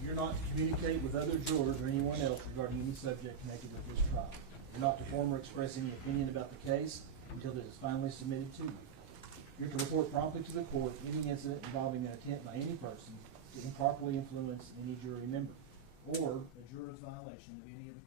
You're not to communicate with other jurors or anyone else regarding any subject connected with this trial. You're not to form or express any opinion about the case until it is finally submitted to you. You're to report promptly to the court any incident involving an attempt by any person to improperly influence any jury member or a juror's violation of any of the